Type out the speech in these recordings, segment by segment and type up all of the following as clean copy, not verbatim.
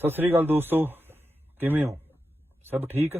सत श्री अकाल दोस्तों, किवें हो? सब ठीक?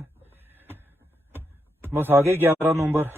बस आ गए 11 नवंबर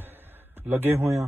लगे हुए हैं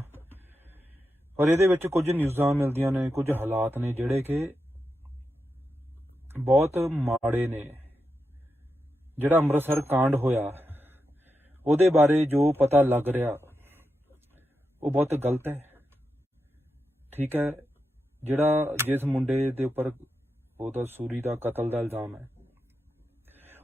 पर ये कुछ न्यूज़ां मिलदियां ने, कुछ हालात ने जिहड़े कि बहुत माड़े ने। जिहड़ा अमृतसर कांड होया उहदे बारे जो पता लग रहा वो बहुत गलत है। ठीक है, जिहड़ा जिस मुंडे दे उपर ਉਹਦਾ सूरी का कतल का इल्जाम है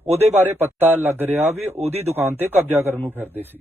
ਉਹਦੇ बारे पता लग रहा भी ਉਹਦੀ दुकान ते कब्जा करन नूं फिरदे सी।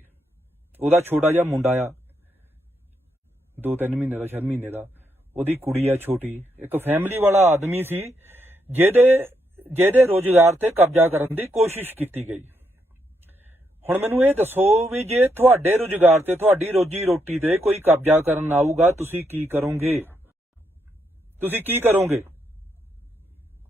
ਉਹਦਾ छोटा जिहा मुंडा आ 2-3 महीने का, शायद महीने का, ਉਹਦੀ कुड़ी है छोटी, एक फैमिली वाला आदमी सी ਜਿਹਦੇ रोजगार ते कब्जा करन दी कोशिश की गई। हुण मैनूं ये दसो भी जे तुहाडे रोजगार ते तुहाडी रोजी रोटी ते कोई कब्जा करन आऊगा तुसीं की करोगे? तुसीं की करोगे?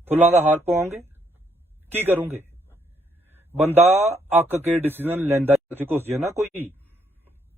फुल्लां दा हार पवाओगे? की करोगे? बंदा अक के डिसीजन लैंदा घुस जाए ना कोई,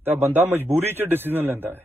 तो बंदा मजबूरी च डिसीजन लैंदा है।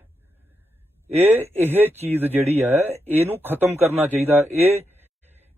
ये चीज़ जिहड़ी है इहनूं खत्म करना चाहिए। ये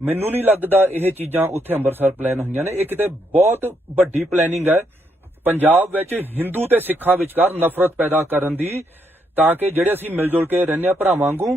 मैनूं नहीं लगदा ये चीज़ां उत्थे अंमृतसर प्लान होईयां ने। ये किते बहुत वड्डी प्लैनिंग है पंजाब विच हिंदू ते सिखां विचकार नफरत पैदा करन दी, तां कि जिहड़े असीं मिल जुल के रहने भरा वांगू।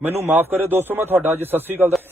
मैनूं माफ करो दोस्तों, मैं तुहाडा अज सत श्री अकाल दा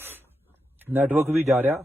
नैटवर्क भी जा रहा।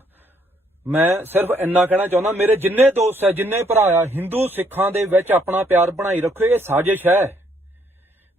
मैं सिर्फ इन्ना कहना चाहना, मेरे जिन्ने दोस्त है, जिन्ने भरा आ, हिंदू सिखां दे विच अपना प्यार बनाई रखो। ये साजिश है,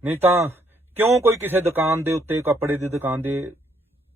नहीं तां क्यों कोई किसी दुकान दे उत्ते, कपड़े दी दुकान दे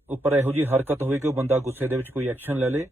उपर इहो जी हरकत होई कि बंदा गुस्से दे विच कोई एक्शन ले ले।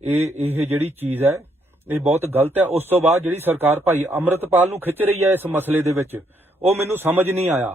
ये जिहड़ी चीज़ है ये बहुत गलत है। उस तो बाद जिहड़ी सरकार भाई अमृतपाल नूं खिच रही है इस मसले दे विच, वो मैनूं समझ नहीं आया।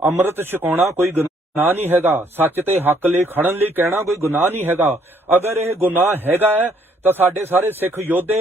अमृत छकाउणा कोई गुनाह नहीं हैगा, सच ते हक लई खड़न लई कहना कोई गुनाह नहीं हैगा। अगर यह गुनाह हैगा है तो साडे सारे सिख योद्धे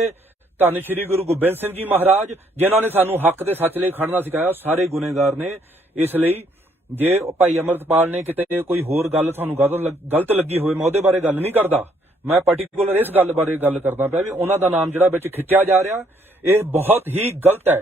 धन श्री गुरु गोबिंद सिंह जी महाराज जिन्होंने ने सानू हक ते सच लई खड़ना सिखाया, सारे गुनेगार ने। इसलिए जे भाई अमृतपाल ने किते कोई होर गल थानू गलत लगी होवे, मैं उहदे बारे गल नहीं करदा। मैं पर्टिकुलर इस गल बारे गल करदा पिया भी उन्हां दा नाम जिहड़ा विच खिच्चिया जा रहा यह बहुत ही गलत है।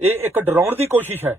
ये एक डराउण दी कोशिश है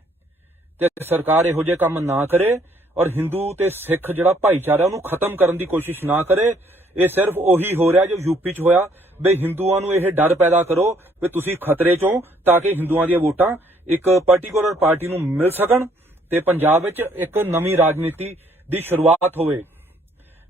ते सरकार इहो जिहे काम ना करे और हिंदू ते सिख जिहड़ा भाईचारा उहनूं खत्म करन दी कोशिश ना करे। ये सिर्फ उही हो रहा जो यूपी च होया भी हिंदुआं नूं यह डर पैदा करो भी तुसीं खतरे चों, ताकि हिंदुआं दी वोटां एक पर्टिकुलर पार्टी नूं मिल सकण ते पंजाब विच एक नवीं राजनीति दी शुरुआत होवे।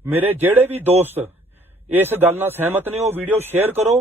मेरे जिहड़े भी दोस्त इस गल नाल सहमत ने वो वीडियो शेयर करो।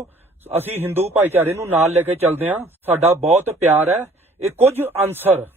असीं हिंदू भाईचारे नूं नाल लेके चलदे हां, साडा बहुत प्यार है। ये कुछ अंसर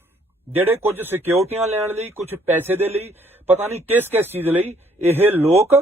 ਜਿਹੜੇ कुछ सिक्योरिटियां लैण लई, कुछ पैसे दे लई, पता नहीं किस किस चीज़ लई ਇਹ लोग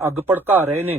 अग भड़का रहे ने।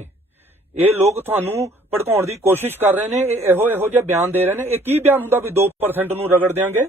ਇਹ लोग ਤੁਹਾਨੂੰ ਭੜਕਾਉਣ ਦੀ कोशिश कर रहे ने। ਇਹੋ ਜਿਹਾ ਬਿਆਨ ਦੇ ਰਹੇ ਨੇ। ਇਹ ਕੀ ਬਿਆਨ ਹੁੰਦਾ ਵੀ 2% ਨੂੰ ਰਗੜ ਦੇਾਂਗੇ?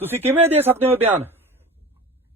ਤੁਸੀਂ ਕਿਵੇਂ ਦੇ ਸਕਦੇ ਹੋ ਬਿਆਨ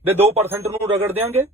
ਵੀ 2% ਨੂੰ ਰਗੜ ਦੇਾਂਗੇ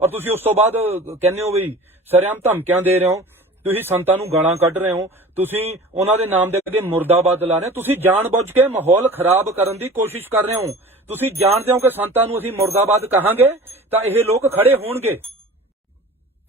ਔਰ ਤੁਸੀਂ ਉਸ ਤੋਂ ਬਾਅਦ ਕਹਿੰਦੇ ਹੋ ਵੀ ਸਰੇਆਮ ਧਮਕੀਆਂ ਦੇ ਰਹੇ ਹੋ, ਤੁਸੀਂ ਸੰਤਾਂ ਨੂੰ ਗਾਲਾਂ ਕੱਢ ਰਹੇ ਹੋ, ਤੁਸੀਂ ਉਹਨਾਂ ਦੇ ਨਾਮ ਦੇ ਅੱਗੇ ਮੁਰਦਾਬਾਦ ਲਾ ਰਹੇ ਹੋ, ਤੁਸੀਂ ਜਾਣਬੁੱਝ ਕੇ ਮਾਹੌਲ ਖਰਾਬ ਕਰਨ ਦੀ ਕੋਸ਼ਿਸ਼ ਕਰ ਰਹੇ ਹੋ। ਤੁਸੀਂ ਜਾਣਦੇ ਹੋ ਕਿ ਸੰਤਾਂ ਨੂੰ ਅਸੀਂ ਮੁਰਦਾਬਾਦ ਕਹਾਂਗੇ ਤਾਂ ਇਹ ਲੋਕ ਖੜੇ ਹੋਣਗੇ।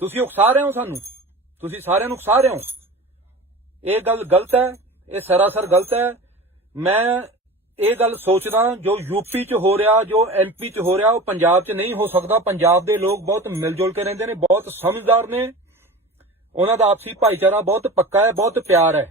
ਤੁਸੀਂ ਉਕਸਾ ਰਹੇ ਹੋ ਸਾਨੂੰ, ਤੁਸੀਂ ਸਾਰਿਆਂ ਨੂੰ ਉਕਸਾ ਰਹੇ ਹੋ। ਇਹ ਗੱਲ ਗਲਤ ਹੈ, ਇਹ ਸਰਾਸਰ ਗਲਤ ਹੈ। ਮੈਂ ਇਹ ਗੱਲ ਸੋਚਦਾ ਜੋ यूपी च हो रहा, जो MP च हो रहा, वो पंजाब च नहीं हो सकता। पंजाब के लोग बहुत मिलजुल के रहते हैं, बहुत समझदार ने, उन्हां दा आपसी भाईचारा बहुत पक्का है, बहुत प्यार है।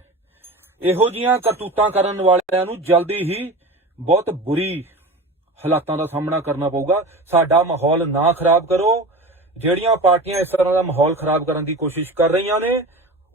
इहो जिहियां करतूतां करन वालियां नूं जल्दी ही बहुत बुरी हालातां दा सामना करना पऊगा। साडा माहौल ना खराब करो। जिहड़ियां पार्टियां इस तरह दा माहौल खराब करन दी कोशिश कर रहीआं ने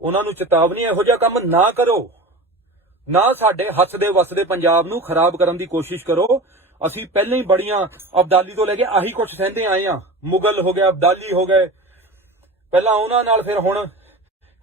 उन्हां नूं चेतावनी, इहो जिहा काम ना करो। ना साडे हसदे वसदे पंजाब नूं खराब करन दी कोशिश करो। असीं पहले ही बड़ियां अबदाली तो लैके आही कुछ सहंदे आए हां। मुगल हो गए, अबदाली हो गए, पहला उन्हां नाल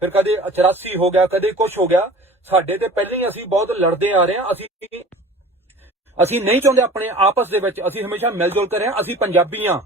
फिर कदे 84 हो गया, कदे कुछ हो गया। साडे ते पहले ही असीं बहुत लड़दे आ रहे हां। असीं नहीं चाहुंदे अपने आपस दे विच, असीं हमेशा मिलजुल के रहे हां। असीं पंजाबी हां,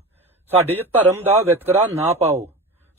साडे च धर्म दा वितकरा ना पाओ,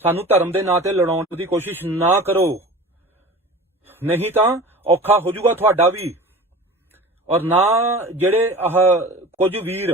सानू धर्म दे नां ते लड़ाउण दी कोशिश ना करो, नहीं तां औखा हो जाऊगा तुहाडा भी। और ना जिहड़े कुछ वीर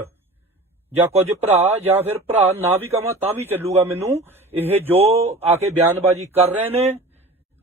ਜਾਂ ਕੁਝ ਭਰਾ ਜਾਂ ਫਿਰ ਭਰਾ ਨਾ ਵੀ ਕਵਾਂ ਤਾਂ ਵੀ ਚੱਲੂਗਾ ਮੈਨੂੰ। ਇਹ ਜੋ ਆ ਕੇ ਬਿਆਨਬਾਜ਼ੀ ਕਰ ਰਹੇ ਨੇ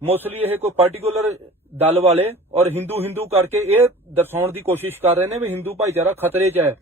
ਮੋਸਟਲੀ ਇਹ ਕੋਈ ਪਾਰਟਿਕੂਲਰ ਦਲ ਵਾਲੇ ਔਰ ਹਿੰਦੂ ਕਰਕੇ ਇਹ ਦਰਸਾਉਣ ਦੀ ਕੋਸ਼ਿਸ਼ ਕਰ ਰਹੇ ਨੇ ਵੀ ਹਿੰਦੂ ਭਾਈਚਾਰਾ ਖਤਰੇ 'ਚ ਹੈ।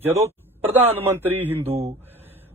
ਜਦੋਂ ਪ੍ਰਧਾਨ ਮੰਤਰੀ ਹਿੰਦੂ,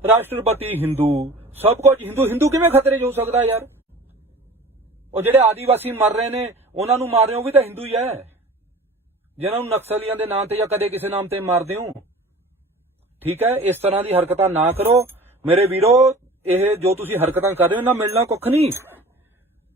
ਰਾਸ਼ਟਰਪਤੀ ਹਿੰਦੂ, ਸਭ ਕੁਝ ਹਿੰਦੂ। ਹਿੰਦੂ ਕਿਵੇਂ ਖਤਰੇ 'ਚ ਹੋ ਸਕਦਾ ਯਾਰ? ਉਹ ਜਿਹੜੇ ਆਦੀਵਾਸੀ ਮਰ ਰਹੇ ਨੇ ਉਹਨਾਂ ਨੂੰ ਮਾਰ ਰਹੇ ਹੋ ਵੀ ਤਾਂ ਹਿੰਦੂ ਹੀ ਹੈ, ਜਿਨ੍ਹਾਂ ਨੂੰ ਨਕਸਲੀਆਂ ਦੇ ਨਾਂ ਤੇ ਜਾਂ ਕਦੇ ਕਿਸੇ ਨਾਮ ਤੇ ਮਾਰਦੇ ਹੋ। ਠੀਕ ਹੈ, ਇਸ ਤਰ੍ਹਾਂ ਦੀ ਹਰਕਤਾਂ ਨਾ ਕਰੋ ਮੇਰੇ ਵੀਰੋ। ਇਹ ਜੋ ਤੁਸੀਂ ਹਰਕਤਾਂ ਕਰ ਰਹੇ ਹੋ ਨਾ, ਮਿਲਣਾ ਕੁੱਖ ਨਹੀਂ।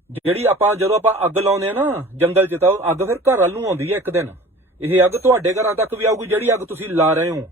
ਜਿਹੜੀ ਜਦੋਂ ਆਪਾਂ ਅੱਗ ਲਾਉਂਦੇ ਆ ਨਾ ਜੰਗਲ 'ਚ, ਤਾਂ ਉਹ ਅੱਗ ਫਿਰ ਘਰ ਵੱਲ ਨੂੰ ਆਉਂਦੀ ਹੈ ਇੱਕ ਦਿਨ। ਇਹ ਅੱਗ ਤੁਹਾਡੇ ਘਰਾਂ ਤੱਕ ਵੀ ਆਊਗੀ। ਜਿਹੜੀ ਅੱਗ ਤੁਸੀਂ ਲਾ ਰਹੇ ਹੋ,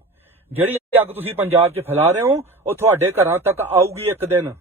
ਜਿਹੜੀ ਅੱਗ ਤੁਸੀਂ ਪੰਜਾਬ 'ਚ ਫੈਲਾ ਰਹੇ ਹੋ, ਉਹ ਤੁਹਾਡੇ ਘਰਾਂ ਤੱਕ ਆਊਗੀ ਇੱਕ ਦਿਨ।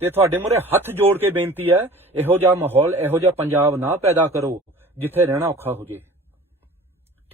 ਤੇ ਤੁਹਾਡੇ ਮੂਹਰੇ ਹੱਥ ਜੋੜ ਕੇ ਬੇਨਤੀ ਹੈ, ਇਹੋ ਜਿਹਾ ਮਾਹੌਲ, ਇਹੋ ਜਿਹਾ ਪੰਜਾਬ ਨਾ ਪੈਦਾ ਕਰੋ ਜਿੱਥੇ ਰਹਿਣਾ ਔਖਾ ਹੋ ਜੇ।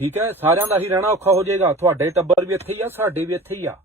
ਠੀਕ ਹੈ, ਸਾਰਿਆਂ ਦਾ ਹੀ ਰਹਿਣਾ ਔਖਾ ਹੋ ਜਾਏਗਾ। ਤੁਹਾਡੇ ਟੱਬਰ ਵੀ ਇੱਥੇ ਹੀ ਆ, ਸਾਡੇ ਵੀ ਇੱਥੇ ਹੀ ਆ।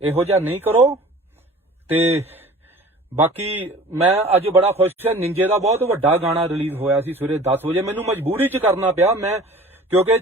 ਇਹੋ ਜਿਹਾ ਨਹੀਂ ਕਰੋ। ਤੇ ਬਾਕੀ ਮੈਂ ਅੱਜ ਬੜਾ ਖੁਸ਼ ਹਾਂ, ਨਿੰਜੇ ਦਾ ਬਹੁਤ ਵੱਡਾ ਗਾਣਾ ਰਿਲੀਜ਼ ਹੋਇਆ ਸੀ ਸਵੇਰੇ 10 ਵਜੇ। ਮੈਨੂੰ ਮਜਬੂਰੀ 'ਚ ਕਰਨਾ ਪਿਆ, ਮੈਂ ਕਿਉਂਕਿ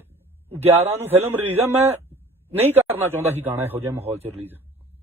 11 ਨੂੰ ਫਿਲਮ ਰਿਲੀਜ਼ ਆ। ਮੈਂ ਨਹੀਂ ਕਰਨਾ ਚਾਹੁੰਦਾ ਸੀ ਗਾਣਾ ਇਹੋ ਜਿਹੇ ਮਾਹੌਲ 'ਚ ਰਿਲੀਜ਼,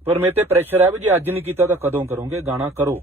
ਪਰ ਮੇਰੇ ਤੇ ਪ੍ਰੈਸ਼ਰ ਹੈ ਵੀ ਜੇ ਅੱਜ ਨਹੀਂ ਕੀਤਾ ਤਾਂ ਕਦੋਂ ਕਰੋਗੇ? ਗਾਣਾ ਕਰੋ,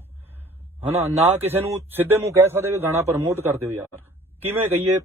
ਹਨਾ। ਨਾ ਕਿਸੇ ਨੂੰ ਸਿੱਧੇ ਮੂੰਹ ਕਹਿ ਸਕਦੇ ਵੀ ਗਾਣਾ ਪ੍ਰਮੋਟ ਕਰ ਦਿਓ ਯਾਰ, ਕਿਵੇਂ ਕਹੀਏ?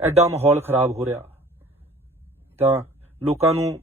ਐਡਾ ਮਾਹੌਲ ਖਰਾਬ ਹੋ ਰਿਹਾ ਤਾਂ ਲੋਕਾਂ ਨੂੰ।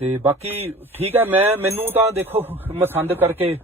ਤੇ ਬਾਕੀ ਠੀਕ ਹੈ, ਮੈਨੂੰ ਤਾਂ ਦੇਖੋ ਮਸੰਦ ਕਰਕੇ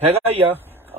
ਹੈਗਾ ਹੀ ਆ,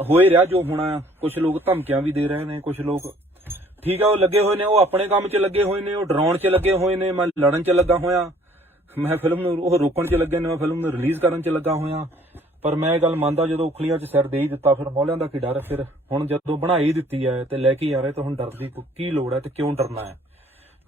ਹੋਏ ਰਿਹਾ ਜੋ ਹੋਣਾ। ਕੁਝ ਲੋਕ ਧਮਕੀਆਂ ਵੀ ਦੇ ਰਹੇ ਨੇ, ਕੁਝ ਲੋਕ ਠੀਕ ਹੈ ਉਹ ਲੱਗੇ ਹੋਏ ਨੇ, ਉਹ ਆਪਣੇ ਕੰਮ 'ਚ ਲੱਗੇ ਹੋਏ ਨੇ, ਉਹ ਡਰਾਉਣ 'ਚ ਲੱਗੇ ਹੋਏ ਨੇ। ਮੈਂ ਲੜਨ 'ਚ ਲੱਗਾ ਹੋਇਆ, ਮੈਂ ਫਿਲਮ ਨੂੰ ਉਹ ਰੋਕਣ 'ਚ ਲੱਗੇ ਨੇ, ਮੈਂ ਫਿਲਮ ਨੂੰ ਰਿਲੀਜ਼ ਕਰਨ 'ਚ ਲੱਗਾ ਹੋਇਆ। ਪਰ ਮੈਂ ਇਹ ਗੱਲ ਮੰਨਦਾ, ਜਦੋਂ ਉਖਲੀਆਂ 'ਚ ਸਿਰ ਦੇ ਹੀ ਦਿੱਤਾ ਫਿਰ ਮੌਲਿਆਂ ਦਾ ਕੀ ਡਰ। ਫਿਰ ਹੁਣ ਜਦੋਂ ਬਣਾ ਹੀ ਦਿੱਤੀ ਹੈ ਤੇ ਲੈ ਕੇ ਆ ਰਹੇ ਤਾਂ ਹੁਣ ਡਰ ਦੀ ਕੀ ਲੋੜ ਹੈ ਤੇ ਕਿਉਂ ਡਰਨਾ ਹੈ?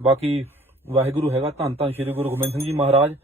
ਬਾਕੀ ਵਾਹਿਗੁਰੂ ਹੈਗਾ, ਧੰਨ ਧੰਨ ਸ਼੍ਰੀ ਗੁਰੂ ਗੋਬਿੰਦ ਸਿੰਘ ਜੀ ਮਹਾਰਾਜ,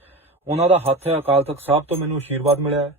ਉਹਨਾਂ ਦਾ ਹੱਥ ਹੈ। ਅਕਾਲ ਤਖਤ ਸਾਹਿਬ ਤੋਂ ਮੈਨੂੰ ਆਸ਼ੀਰਵਾਦ ਮਿਲਿਆ ਹੈ।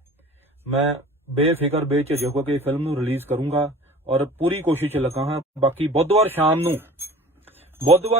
ਮੈਂ ਬੇਫਿਕਰ ਬੇਝਿਜਕ ਹੋ ਕੇ ਫਿਲਮ ਨੂੰ ਰਿਲੀਜ਼ ਕਰੂੰਗਾ ਔਰ ਪੂਰੀ ਕੋਸ਼ਿਸ਼ 'ਚ ਲੱਗਾ ਹਾਂ। ਬਾਕੀ ਬੁੱਧਵਾਰ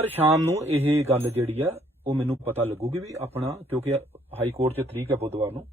ਸ਼ਾਮ ਨੂੰ ਇਹ ਗੱਲ ਜਿਹੜੀ ਆ ਉਹ ਮੈਨੂੰ ਪਤਾ ਲੱਗੂਗੀ ਵੀ ਆਪਣਾ, ਕਿਉਂਕਿ ਹਾਈ ਕੋਰਟ 'ਚ ਤਰੀਕ ਹੈ ਬੁੱਧਵਾਰ ਨੂੰ।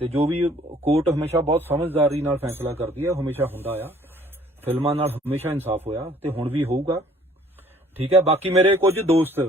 ਤੇ ਜੋ ਵੀ ਕੋਰਟ ਹਮੇਸ਼ਾ ਬਹੁਤ ਸਮਝਦਾਰੀ ਨਾਲ ਫੈਸਲਾ ਕਰਦੀ ਹੈ, ਹਮੇਸ਼ਾ ਹੁੰਦਾ ਆ। ਫਿਲਮਾਂ ਨਾਲ ਹਮੇਸ਼ਾ ਇਨਸਾਫ ਹੋਇਆ ਤੇ ਹੁਣ ਵੀ ਹੋਊਗਾ। ਠੀਕ ਹੈ, ਬਾਕੀ ਮੇਰੇ ਕੁਝ ਦੋਸਤ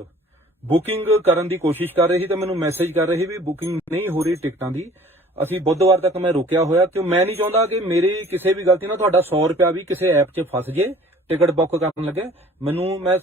ਬੁਕਿੰਗ ਕਰਨ ਦੀ ਕੋਸ਼ਿਸ਼ ਕਰ ਰਹੇ ਸੀ ਤੇ ਮੈਨੂੰ ਮੈਸੇਜ ਕਰ ਰਹੇ ਸੀ ਵੀ ਬੁਕਿੰਗ ਨਹੀਂ ਹੋ ਰਹੀ ਟਿਕਟਾਂ ਦੀ। ਅਸੀਂ ਬੁੱਧਵਾਰ ਤੱਕ ਮੈਂ ਰੋਕਿਆ ਹੋਇਆ, ਕਿਉਂ ਮੈਂ ਨਹੀਂ ਚਾਹੁੰਦਾ ਕਿ ਮੇਰੀ ਕਿਸੇ ਵੀ ਗਲਤੀ ਨਾਲ ਤੁਹਾਡਾ 100 ਰੁਪਇਆ ਵੀ ਕਿਸੇ ਐਪ 'ਚ ਫਸ ਜੇ ਟਿਕਟ ਬੁੱਕ ਕਰਨ ਲੱਗੇ। ਮੈਂ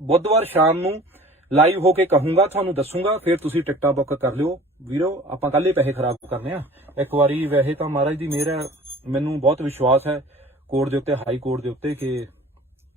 ਬੁੱਧਵਾਰ ਸ਼ਾਮ ਨੂੰ ਲਾਈਵ ਹੋ ਕੇ ਕਹੂੰਗਾ, ਤੁਹਾਨੂੰ ਦੱਸੂਗਾ, ਫਿਰ ਤੁਸੀਂ ਟਿਕਟਾਂ ਬੁੱਕ ਕਰ ਲਿਓ ਵੀਰੋ। ਆਪਾਂ ਕੱਲ ਹੀ ਪੈਸੇ ਖਰਾਬ ਕਰਨੇ ਆ ਇੱਕ ਵਾਰੀ। ਵੈਸੇ ਤਾਂ ਮਹਾਰਾਜ ਦੀ ਮਿਹਰ ਹੈ, ਮੈਨੂੰ ਬਹੁਤ ਵਿਸ਼ਵਾਸ ਹੈ ਕੋਰਟ ਦੇ ਉੱਤੇ, ਹਾਈ ਕੋਰਟ ਦੇ ਉੱਤੇ, ਕਿ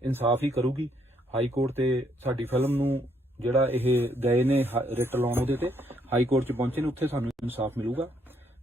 ਇਨਸਾਫ ਹੀ ਕਰੂਗੀ ਹਾਈ ਕੋਰਟ। ਤੇ ਸਾਡੀ ਫਿਲਮ ਨੂੰ ਜਿਹੜਾ ਇਹ ਗਏ ਨੇ ਰਿਟ ਲਾਉਣ, ਉਹਦੇ ਤੇ ਹਾਈ ਕੋਰਟ 'ਚ ਪਹੁੰਚੇ ਨੇ, ਉੱਥੇ ਸਾਨੂੰ ਇਨਸਾਫ ਮਿਲੂਗਾ।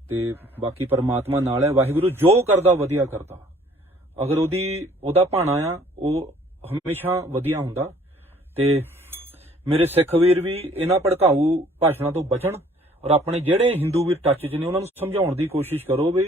ਤੇ ਬਾਕੀ ਪਰਮਾਤਮਾ ਨਾਲ ਹੈ, ਵਾਹਿਗੁਰੂ ਜੋ ਕਰਦਾ ਵਧੀਆ ਕਰਦਾ। ਅਗਰ ਉਹਦਾ ਭਾਣਾ ਆ ਉਹ ਹਮੇਸ਼ਾ ਵਧੀਆ ਹੁੰਦਾ। ਤੇ ਮੇਰੇ ਸਿੱਖ ਵੀਰ ਵੀ ਇਹਨਾਂ ਭੜਕਾਊ ਭਾਸ਼ਣਾਂ ਤੋਂ ਬਚਣ ਔਰ ਆਪਣੇ ਜਿਹੜੇ ਹਿੰਦੂ ਵੀਰ ਟੱਚ 'ਚ ਨੇ ਉਹਨਾਂ ਨੂੰ ਸਮਝਾਉਣ ਦੀ ਕੋਸ਼ਿਸ਼ ਕਰੋ ਵੀ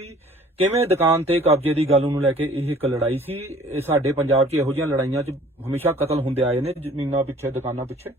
ਕਿਵੇਂ ਦੁਕਾਨ ਤੇ ਕਬਜ਼ੇ ਦੀ ਗੱਲ ਨੂੰ ਲੈ ਕੇ ਇਹ ਇੱਕ ਲੜਾਈ ਸੀ। ਇਹ ਸਾਡੇ ਪੰਜਾਬ 'ਚ ਇਹੋ ਜਿਹੀਆਂ ਲੜਾਈਆਂ 'ਚ ਹਮੇਸ਼ਾ ਕਤਲ ਹੁੰਦੇ ਆਏ ਨੇ, ਜ਼ਮੀਨਾਂ ਪਿੱਛੇ, ਦੁਕਾਨਾਂ ਪਿੱਛੇ।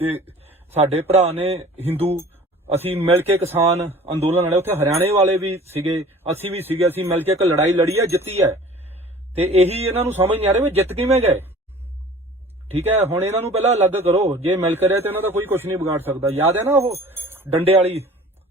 ਤੇ ਸਾਡੇ ਭਰਾ ਨੇ ਹਿੰਦੂ, ਅਸੀਂ ਮਿਲ ਕੇ ਕਿਸਾਨ ਅੰਦੋਲਨ ਲੜੇ, ਉੱਥੇ ਹਰਿਆਣੇ ਵਾਲੇ ਵੀ ਸੀਗੇ, ਅਸੀਂ ਵੀ ਸੀਗੇ, ਅਸੀਂ ਮਿਲ ਕੇ ਇੱਕ ਲੜਾਈ ਲੜੀ ਹੈ, ਜਿੱਤੀ ਹੈ। ਤੇ ਇਹੀ ਇਹਨਾਂ ਨੂੰ ਸਮਝ ਨਹੀਂ ਆ ਰਿਹਾ ਵੀ ਜਿੱਤ ਕਿਵੇਂ ਗਏ। ਠੀਕ ਹੈ, ਹੁਣ ਇਹਨਾਂ ਨੂੰ ਪਹਿਲਾਂ ਅਲੱਗ ਕਰੋ। ਜੇ ਮਿਲ ਕਰਿਆ ਤੇ ਇਹਨਾਂ ਦਾ ਕੋਈ ਕੁਝ ਨਹੀਂ ਵਿਗਾੜ ਸਕਦਾ। ਯਾਦ ਹੈ ਨਾ ਉਹ ਡੰਡੇ ਵਾਲੀ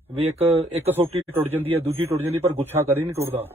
ਵੀ ਇੱਕ ਸੋਟੀ ਟੁੱਟ ਜਾਂਦੀ ਹੈ, ਦੂਜੀ ਟੁੱਟ ਜਾਂਦੀ, ਪਰ ਗੁੱਛਾ ਕਦੇ ਨਹੀਂ ਟੁੱਟਦਾ।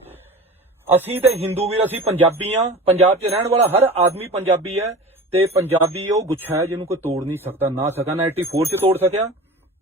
ਅਸੀਂ ਤੇ ਹਿੰਦੂ ਵੀਰ, ਅਸੀਂ ਪੰਜਾਬੀ ਆ। ਪੰਜਾਬ 'ਚ ਰਹਿਣ ਵਾਲਾ ਹਰ ਆਦਮੀ ਪੰਜਾਬੀ ਹੈ ਤੇ ਪੰਜਾਬੀ ਉਹ ਗੁੱਛਾ ਹੈ ਜਿਹਨੂੰ ਕੋਈ ਤੋੜ ਨਹੀਂ ਸਕਦਾ। ਨਾ 84 'ਚ ਤੋੜ ਸਕਿਆ,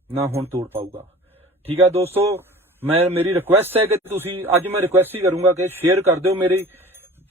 ਨਾ ਹੁਣ ਤੋੜ ਪਾਊਗਾ। ਠੀਕ ਹੈ ਦੋਸਤੋ, ਮੇਰੀ ਰਿਕੁਐਸਟ ਹੈ ਕਿ ਤੁਸੀਂ, ਅੱਜ ਮੈਂ ਰਿਕੁਐਸਟ ਹੀ ਕਰੂੰਗਾ ਕਿ ਸ਼ੇਅਰ ਕਰ ਦਿਓ। ਮੇਰੀ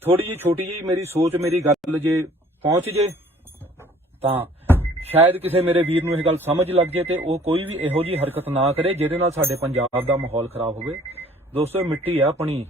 ਥੋੜੀ ਜਿਹੀ ਛੋਟੀ ਜਿਹੀ ਮੇਰੀ ਸੋਚ, ਮੇਰੀ ਗੱਲ ਜੇ ਪਹੁੰਚ ਜੇ ਤਾਂ ਸ਼ਾਇਦ ਕਿਸੇ ਮੇਰੇ ਵੀਰ ਨੂੰ ਇਹ ਗੱਲ ਸਮਝ ਲੱਗ ਜੇ ਤੇ ਉਹ ਕੋਈ ਵੀ ਇਹੋ ਜਿਹੀ ਹਰਕਤ ਨਾ ਕਰੇ ਜਿਹਦੇ ਨਾਲ ਸਾਡੇ ਪੰਜਾਬ ਦਾ ਮਾਹੌਲ ਖਰਾਬ ਹੋਵੇ। ਦੋਸਤੋ, ਮਿੱਟੀ ਆ ਆਪਣੀ,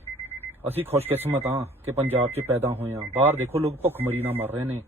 ਅਸੀਂ ਖੁਸ਼ਕਿਸਮਤ ਹਾਂ ਕਿ ਪੰਜਾਬ 'ਚ ਪੈਦਾ ਹੋਏ ਹਾਂ। ਬਾਹਰ ਦੇਖੋ ਲੋਕ ਭੁੱਖਮਰੀ ਨਾਲ ਮਰ ਰਹੇ ਨੇ,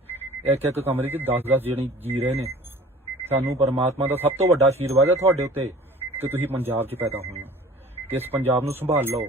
ਇੱਕ ਕਮਰੇ 'ਚ 10-10 ਜਣੇ ਜੀ ਰਹੇ ਨੇ। ਸਾਨੂੰ ਪਰਮਾਤਮਾ ਦਾ ਸਭ ਤੋਂ ਵੱਡਾ ਆਸ਼ੀਰਵਾਦ ਹੈ ਤੁਹਾਡੇ ਉੱਤੇ ਕਿ ਤੁਸੀਂ ਪੰਜਾਬ 'ਚ ਪੈਦਾ ਹੋਏ ਹੋ। ਕਿ ਇਸ ਪੰਜਾਬ ਨੂੰ ਸੰਭਾਲ ਲਓ,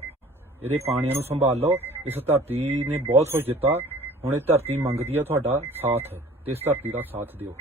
ਇਹਦੇ ਪਾਣੀਆਂ ਨੂੰ ਸੰਭਾਲ ਲਓ। ਇਸ ਧਰਤੀ ਨੇ ਬਹੁਤ ਕੁਝ ਦਿੱਤਾ, ਹੁਣ ਇਹ ਧਰਤੀ ਮੰਗਦੀ ਹੈ ਤੁਹਾਡਾ ਸਾਥ ਤੇ ਇਸ ਧਰਤੀ ਦਾ ਸਾਥ ਦਿਓ।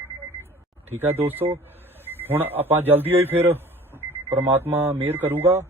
ਠੀਕ ਹੈ ਦੋਸਤੋ, ਹੁਣ ਆਪਾਂ ਜਲਦੀ ਹੋਈ ਫਿਰ ਪਰਮਾਤਮਾ ਮਿਹਰ ਕਰੂਗਾ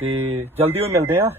ਤੇ ਜਲਦੀ ਹੋਈ ਮਿਲਦੇ ਆ।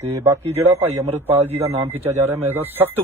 ਤੇ ਬਾਕੀ ਜਿਹੜਾ ਭਾਈ ਅਮਰਤਪਾਲ ਜੀ ਦਾ ਨਾਮ ਖਿੱਚਿਆ ਜਾ ਰਿਹਾ, ਮੈਂ ਇਹਦਾ ਸਖਤ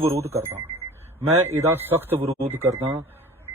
ਵਿਰੋਧ ਕਰਦਾ।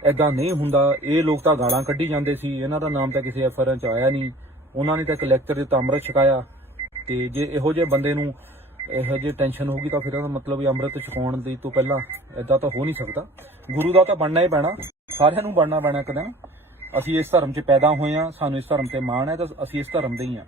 ਐਦਾਂ ਨਹੀਂ ਹੁੰਦਾ। ਇਹ ਲੋਕ ਤਾਂ ਗਾਲਾਂ ਕੱਢੀ ਜਾਂਦੇ ਸੀ, ਇਹਨਾਂ ਦਾ ਨਾਮ ਤਾਂ ਕਿਸੇ ਐਫਆਈਆਰ 'ਚ ਆਇਆ ਨਹੀਂ। ਉਹਨਾਂ ਨੇ ਤਾਂ ਇੱਕ ਲੈਕਚਰ ਦਿੱਤਾ, ਅੰਮ੍ਰਿਤ ਛਕਾਇਆ। ਤੇ ਜੇ ਇਹੋ ਜਿਹੇ ਬੰਦੇ ਨੂੰ ਇਹੋ ਜਿਹੀ ਟੈਨਸ਼ਨ ਹੋਊਗੀ ਤਾਂ ਫਿਰ ਇਹਦਾ ਮਤਲਬ ਵੀ ਅੰਮ੍ਰਿਤ ਛਕਾਉਣ ਦੀ ਤੋਂ ਪਹਿਲਾਂ ਐਦਾਂ ਤਾਂ ਹੋ ਨਹੀਂ ਸਕਦਾ। ਗੁਰੂ ਦਾ ਤਾਂ ਬਣਨਾ ਹੀ ਪੈਣਾ, ਸਾਰਿਆਂ ਨੂੰ ਬਣਨਾ ਪੈਣਾ ਇੱਕ ਦਿਨ। ਅਸੀਂ ਇਸ ਧਰਮ 'ਚ ਪੈਦਾ ਹੋਏ ਆ, ਸਾਨੂੰ ਇਸ ਧਰਮ ਤੇ ਮਾਣ ਹੈ, ਤਾਂ ਅਸੀਂ ਇਸ ਧਰਮ ਦੇ ਹੀ ਆ।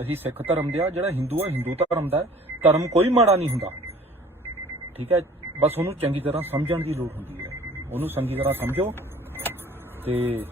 ਅਸੀਂ ਸਿੱਖ ਧਰਮ ਦੇ ਆ। ਜਿਹੜਾ ਹਿੰਦੂ ਆ ਹਿੰਦੂ ਧਰਮ ਦਾ ਧਰਮ ਕੋਈ ਮਾੜਾ ਨਹੀਂ ਹੁੰਦਾ, ਠੀਕ ਹੈ। ਬਸ ਉਹਨੂੰ ਚੰਗੀ ਤਰ੍ਹਾਂ ਸਮਝਣ ਦੀ ਲੋੜ ਹੁੰਦੀ ਹੈ, ਉਹਨੂੰ ਚੰਗੀ ਤਰ੍ਹਾਂ ਸਮਝੋ। ਤੇ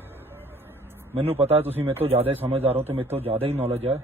ਮੈਨੂੰ ਪਤਾ ਤੁਸੀਂ ਮੇਰੇ ਤੋਂ ਜ਼ਿਆਦਾ ਸਮਝਦਾਰ ਹੋ ਤੇ ਮੇਰੇ ਤੋਂ ਜ਼ਿਆਦਾ ਹੀ ਨੌਲੇਜ ਹੈ।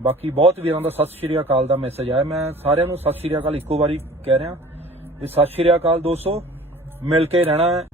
ਬਾਕੀ ਬਹੁਤ ਵੀਰਾਂ ਦਾ ਸਤਿ ਸ਼੍ਰੀ ਅਕਾਲ ਦਾ ਮੈਸੇਜ ਆਇਆ। ਮੈਂ ਸਾਰਿਆਂ ਨੂੰ ਸਤਿ ਸ਼੍ਰੀ ਅਕਾਲ ਇੱਕੋ ਵਾਰੀ ਕਹਿ ਰਿਹਾ ਵੀ ਸਤਿ ਸ਼੍ਰੀ ਅਕਾਲ ਦੋਸਤੋ। ਮਿਲ ਕੇ ਰਹਿਣਾ ਹੈ,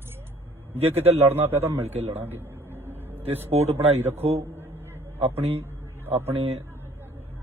ਜੇ ਕਿਤੇ ਲੜਨਾ ਪਿਆ ਤਾਂ ਮਿਲ ਕੇ ਲੜਾਂਗੇ। ਤੇ ਸਪੋਰਟ ਬਣਾਈ ਰੱਖੋ ਆਪਣੀ, ਆਪਣੇ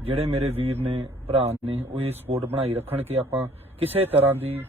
ਜਿਹੜੇ ਮੇਰੇ ਵੀਰ ਨੇ ਭਰਾ ਨੇ ਉਹ ਇਹ ਸਪੋਰਟ ਬਣਾਈ ਰੱਖਣ ਕਿ ਆਪਾਂ ਕਿਸੇ ਤਰ੍ਹਾਂ ਦੀ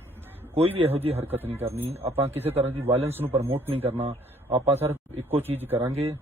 ਕੋਈ ਵੀ ਇਹੋ ਜਿਹੀ ਹਰਕਤ ਨਹੀਂ ਕਰਨੀ, ਆਪਾਂ ਕਿਸੇ ਤਰ੍ਹਾਂ ਦੀ ਵਾਇਲੈਂਸ ਨੂੰ ਪ੍ਰਮੋਟ ਨਹੀਂ ਕਰਨਾ। ਆਪਾਂ ਸਿਰਫ ਇੱਕੋ ਚੀਜ਼ ਕਰਾਂਗੇ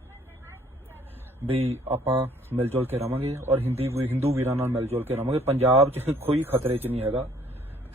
ਵੀ ਆਪਾਂ ਮਿਲ ਜੁਲ ਕੇ ਰਵਾਂਗੇ ਔਰ ਹਿੰਦੂ ਵੀਰਾਂ ਨਾਲ ਮਿਲ ਜੁਲ ਕੇ ਰਵਾਂਗੇ। ਪੰਜਾਬ 'ਚ ਕੋਈ ਖਤਰੇ 'ਚ ਨਹੀਂ ਹੈਗਾ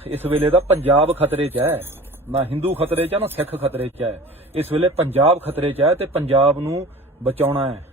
ਇਸ ਵੇਲੇ ਦਾ। ਪੰਜਾਬ ਖਤਰੇ 'ਚ ਹੈ, ਨਾ ਹਿੰਦੂ ਖਤਰੇ 'ਚ ਹੈ ਨਾ ਸਿੱਖ ਖਤਰੇ 'ਚ ਹੈ। ਇਸ ਵੇਲੇ ਪੰਜਾਬ ਖਤਰੇ 'ਚ ਹੈ ਤੇ ਪੰਜਾਬ ਨੂੰ ਬਚਾਉਣਾ ਹੈ।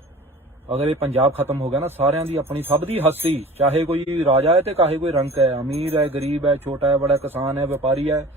ਅਗਰ ਇਹ ਪੰਜਾਬ ਖਤਮ ਹੋ ਗਿਆ ਨਾ, ਸਾਰਿਆਂ ਦੀ ਆਪਣੀ ਸਭ ਦੀ ਹਸਤੀ, ਚਾਹੇ ਕੋਈ ਰਾਜਾ ਹੈ ਤੇ ਚਾਹੇ ਕੋਈ ਰੰਕ ਹੈ, ਅਮੀਰ ਹੈ ਗਰੀਬ ਹੈ, ਛੋਟਾ ਹੈ ਬੜਾ, ਕਿਸਾਨ ਹੈ ਵਪਾਰੀ ਹੈ,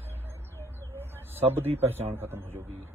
ਸਭ ਦੀ ਪਹਿਚਾਣ ਖਤਮ ਹੋ ਜਾਊਗੀ।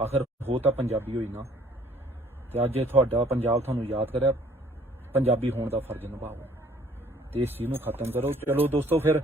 ਆਖਰ ਹੋ ਤਾਂ ਪੰਜਾਬੀ ਹੋਈ ਨਾ। ਤੇ ਅੱਜ ਇਹ ਤੁਹਾਡਾ ਪੰਜਾਬ ਤੁਹਾਨੂੰ ਯਾਦ ਕਰਿਆ, ਪੰਜਾਬੀ ਹੋਣ ਦਾ ਫਰਜ਼ ਨਿਭਾਓ ਤੇ ਇਸ ਚੀਜ਼ ਨੂੰ ਖਤਮ ਕਰੋ। ਚਲੋ ਦੋਸਤੋ, ਫਿਰ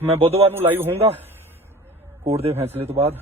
ਮੈਂ ਬੁੱਧਵਾਰ ਨੂੰ ਲਾਈਵ ਹੋਊਂਗਾ ਕੋਰਟ ਦੇ ਫੈਸਲੇ ਤੋਂ ਬਾਅਦ।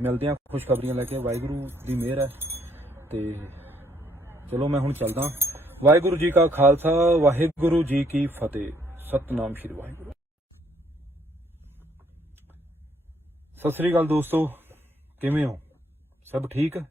ਮਿਲਦੇ ਹਾਂ ਖੁਸ਼ਖਬਰੀਆਂ ਲੈ ਕੇ। ਵਾਹਿਗੁਰੂ ਦੀ ਮਿਹਰ ਹੈ ਤੇ ਚਲੋ ਮੈਂ ਹੁਣ ਚੱਲਦਾ। ਵਾਹਿਗੁਰੂ ਜੀ ਕਾ ਖਾਲਸਾ, ਵਾਹਿਗੁਰੂ ਜੀ ਕੀ ਫਤਿਹ। ਸਤਨਾਮ ਸ਼੍ਰੀ ਵਾਹਿਗੁਰੂ। ਸਤਿ ਸ੍ਰੀ ਅਕਾਲ ਦੋਸਤੋ, ਕਿਵੇਂ ਹੋ? ਸਭ ਠੀਕ?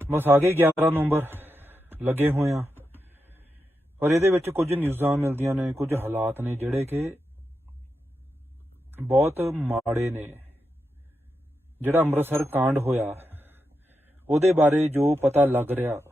ਬਸ ਆ ਗਏ 11 ਨਵੰਬਰ, ਲੱਗੇ ਹੋਏ ਆ। ਪਰ ਇਹਦੇ ਵਿੱਚ ਕੁਝ ਨਿਊਜ਼ਾਂ ਮਿਲਦੀਆਂ ਨੇ, ਕੁਝ ਹਾਲਾਤ ਨੇ ਜਿਹੜੇ ਕਿ ਬਹੁਤ ਮਾੜੇ ਨੇ। ਜਿਹੜਾ ਅੰਮ੍ਰਿਤਸਰ ਕਾਂਡ ਹੋਇਆ ਉਹਦੇ ਬਾਰੇ ਜੋ ਪਤਾ ਲੱਗ ਰਿਹਾ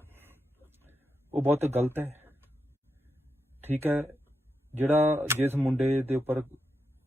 ਉਹ ਬਹੁਤ ਗਲਤ ਹੈ, ਠੀਕ ਹੈ। ਜਿਹੜਾ ਜਿਸ ਮੁੰਡੇ ਦੇ ਉੱਪਰ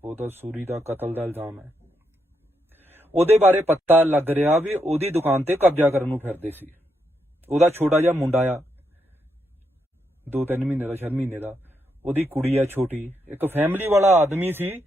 ਉਹਦਾ ਸੂਰੀ ਦਾ ਕਤਲ ਦਾ ਇਲਜ਼ਾਮ ਹੈ, ਉਹਦੇ ਬਾਰੇ ਪਤਾ ਲੱਗ ਰਿਹਾ ਵੀ ਉਹਦੀ ਦੁਕਾਨ ਤੇ ਕਬਜ਼ਾ ਕਰਨ ਨੂੰ ਫਿਰਦੇ ਸੀ। ਉਹਦਾ ਛੋਟਾ ਜਿਹਾ ਮੁੰਡਾ ਆ, 2-3 ਮਹੀਨੇ ਦਾ, ਸ਼ਾਇਦ ਮਹੀਨੇ ਦਾ। ਉਹਦੀ ਕੁੜੀ ਆ ਛੋਟੀ। ਇੱਕ ਫੈਮਿਲੀ ਵਾਲਾ ਆਦਮੀ ਸੀ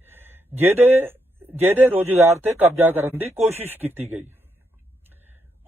ਜਿਹਦੇ ਰੋਜ਼ਗਾਰ ਤੇ ਕਬਜ਼ਾ ਕਰਨ ਦੀ ਕੋਸ਼ਿਸ਼ ਕੀਤੀ ਗਈ।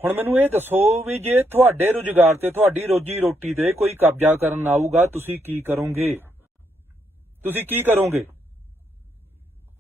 ਹੁਣ ਮੈਨੂੰ ਇਹ ਦੱਸੋ ਵੀ ਜੇ ਤੁਹਾਡੇ ਰੋਜ਼ਗਾਰ ਤੇ, ਤੁਹਾਡੀ ਰੋਜੀ ਰੋਟੀ ਤੇ ਕੋਈ ਕਬਜ਼ਾ ਕਰਨ ਆਊਗਾ, ਤੁਸੀਂ ਕੀ ਕਰੋਗੇ? ਤੁਸੀਂ ਕੀ ਕਰੋਗੇ?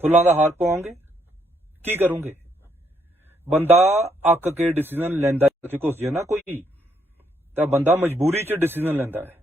ਫੁੱਲਾਂ ਦਾ ਹਾਰ ਪਾਓਗੇ? ਕੀ ਕਰੋਗੇ? ਬੰਦਾ ਅੱਕ ਕੇ ਡਿਸੀਜਨ ਲੈਂਦਾ, ਘੁਸ ਜੇ ਨਾ ਕੋਈ ਤਾਂ ਬੰਦਾ ਮਜਬੂਰੀ 'ਚ ਡਿਸੀਜਨ ਲੈਂਦਾ ਹੈ।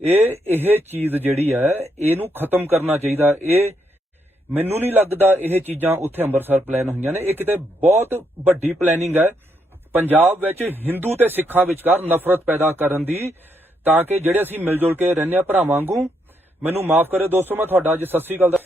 ਇਹ ਚੀਜ਼ ਜਿਹੜੀ ਹੈ ਇਹਨੂੰ ਖਤਮ ਕਰਨਾ ਚਾਹੀਦਾ। ਇਹ ਮੈਨੂੰ ਨਹੀਂ ਲੱਗਦਾ ਇਹ ਚੀਜ਼ਾਂ ਉੱਥੇ ਅੰਮ੍ਰਿਤਸਰ ਪਲਾਨ ਹੋਈਆਂ ਨੇ। ਇਹ ਕਿਤੇ ਬਹੁਤ ਵੱਡੀ ਪਲੈਨਿੰਗ ਹੈ ਪੰਜਾਬ ਵਿੱਚ ਹਿੰਦੂ ਤੇ ਸਿੱਖਾਂ ਵਿਚਕਾਰ ਨਫ਼ਰਤ ਪੈਦਾ ਕਰਨ ਦੀ, ਤਾਂ ਕਿ ਜਿਹੜੇ ਅਸੀਂ ਮਿਲ ਜੁਲ ਕੇ ਰਹਿੰਦੇ ਆ ਭਰਾਵਾਂ ਵਾਂਗੂ। ਮੈਨੂੰ ਮਾਫ ਕਰਿਓ ਦੋਸਤੋ, ਮੈਂ ਤੁਹਾਡਾ ਅੱਜ ਸਤਿ ਸ੍ਰੀ ਅਕਾਲ ਦਾ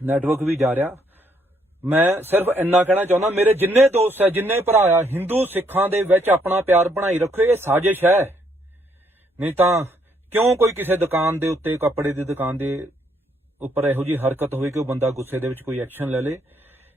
ਨੈਟਵਰਕ ਵੀ ਜਾ ਰਿਹਾ। ਮੈਂ ਸਿਰਫ ਇੰਨਾ ਕਹਿਣਾ ਚਾਹੁੰਦਾ, ਮੇਰੇ ਜਿੰਨੇ ਦੋਸਤ ਹੈ, ਜਿੰਨੇ ਭਰਾ ਆ, ਹਿੰਦੂ ਸਿੱਖਾਂ ਦੇ ਵਿੱਚ ਆਪਣਾ ਪਿਆਰ ਬਣਾਈ ਰੱਖੋ। ਇਹ ਸਾਜ਼ਿਸ਼ ਹੈ, ਨਹੀਂ ਤਾਂ ਕਿਉਂ ਕੋਈ ਕਿਸੇ ਦੁਕਾਨ ਦੇ ਉੱਤੇ, ਕੱਪੜੇ ਦੀ ਦੁਕਾਨ ਦੇ ਉੱਪਰ ਇਹੋ ਜਿਹੀ ਹਰਕਤ ਹੋਵੇ ਕਿ ਉਹ ਬੰਦਾ ਗੁੱਸੇ ਦੇ ਵਿੱਚ ਕੋਈ ਐਕਸ਼ਨ ਲੈ ਲੇ।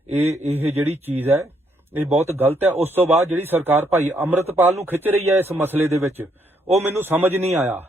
ਇਹ ਜਿਹੜੀ ਚੀਜ਼ ਹੈ ਇਹ ਬਹੁਤ ਗਲਤ ਹੈ। ਉਸ ਤੋਂ ਬਾਅਦ ਜਿਹੜੀ ਸਰਕਾਰ ਭਾਈ ਅੰਮ੍ਰਿਤਪਾਲ ਨੂੰ ਖਿੱਚ ਰਹੀ ਹੈ ਇਸ ਮਸਲੇ ਦੇ ਵਿੱਚ, ਉਹ ਮੈਨੂੰ ਸਮਝ ਨਹੀਂ ਆਇਆ।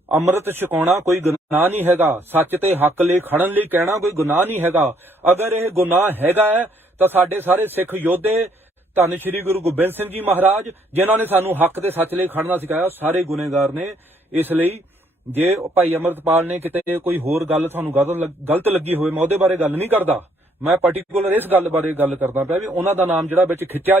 ਅੰਮ੍ਰਿਤ ਛਕਾਉਣਾ ਕੋਈ ਗੁਨਾਹ ਨਹੀਂ ਹੈਗਾ, ਸੱਚ ਤੇ ਹੱਕ ਲਈ ਖੜਨ ਲਈ ਕਹਿਣਾ ਕੋਈ ਗੁਨਾਹ ਨਹੀਂ ਹੈਗਾ। ਅਗਰ ਇਹ ਗੁਨਾਹ ਹੈਗਾ ਹੈ ਤਾਂ ਸਾਡੇ ਸਾਰੇ ਸਿੱਖ ਯੋਧੇ, ਧੰਨ ਸ਼੍ਰੀ ਗੁਰੂ ਗੋਬਿੰਦ ਸਿੰਘ ਜੀ ਮਹਾਰਾਜ, ਜਿਨ੍ਹਾਂ ਨੇ ਸਾਨੂੰ ਹੱਕ ਤੇ ਸੱਚ ਲਈ ਖੜਨਾ ਸਿਖਾਇਆ, ਸਾਰੇ ਗੁਨੇਗਾਰ ਨੇ। ਇਸ ਲਈ ਜੇ ਭਾਈ ਅੰਮ੍ਰਿਤਪਾਲ ਨੇ ਕਿਤੇ ਕੋਈ ਹੋਰ ਗੱਲ ਤੁਹਾਨੂੰ ਗਲਤ ਲੱਗੀ ਹੋਵੇ, ਮੈਂ ਉਹਦੇ ਬਾਰੇ ਗੱਲ ਨਹੀਂ ਕਰਦਾ। ਮੈਂ ਪਾਰਟਿਕੂਲਰ ਇਸ ਗੱਲ ਬਾਰੇ ਗੱਲ ਕਰਦਾ ਪਿਆ ਵੀ ਉਹਨਾਂ ਦਾ ਨਾਮ ਜਿਹੜਾ ਵਿੱਚ ਖਿੱਚਿਆ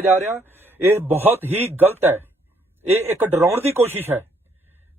ਜਾ ਰਿਹਾ, ਇਹ ਬਹੁਤ ਹੀ ਗਲਤ ਹੈ। ਇਹ ਇੱਕ ਡਰਾਉਣ ਦੀ ਕੋਸ਼ਿਸ਼ ਹੈ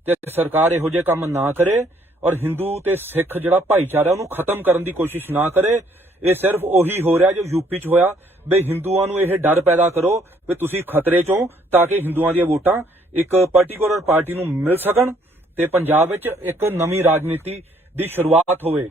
ਤੇ ਸਰਕਾਰ ਇਹੋ ਜਿਹੇ ਕੰਮ ਨਾ ਕਰੇ ਔਰ ਹਿੰਦੂ ਤੇ ਸਿੱਖ ਜਿਹੜਾ ਭਾਈਚਾਰਾ ਉਹਨੂੰ ਖਤਮ ਕਰਨ ਦੀ ਕੋਸ਼ਿਸ਼ ਨਾ ਕਰੇ। ਇਹ ਸਿਰਫ ਉਹੀ ਹੋ ਰਿਹਾ ਜੋ ਯੂਪੀ 'ਚ ਹੋਇਆ ਵੀ ਹਿੰਦੂਆਂ ਨੂੰ ਇਹ ਡਰ ਪੈਦਾ ਕਰੋ ਵੀ ਤੁਸੀਂ ਖਤਰੇ 'ਚੋਂ, ਤਾਂ ਕਿ ਹਿੰਦੂਆਂ ਦੀਆਂ ਵੋਟਾਂ ਇੱਕ ਪਾਰਟਿਕੂਲਰ ਪਾਰਟੀ ਨੂੰ ਮਿਲ ਸਕਣ ਤੇ ਪੰਜਾਬ ਵਿੱਚ ਇੱਕ ਨਵੀਂ ਰਾਜਨੀਤੀ ਦੀ ਸ਼ੁਰੂਆਤ ਹੋਵੇ।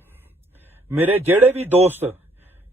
ਮੇਰੇ ਜਿਹੜੇ ਵੀ ਦੋਸਤ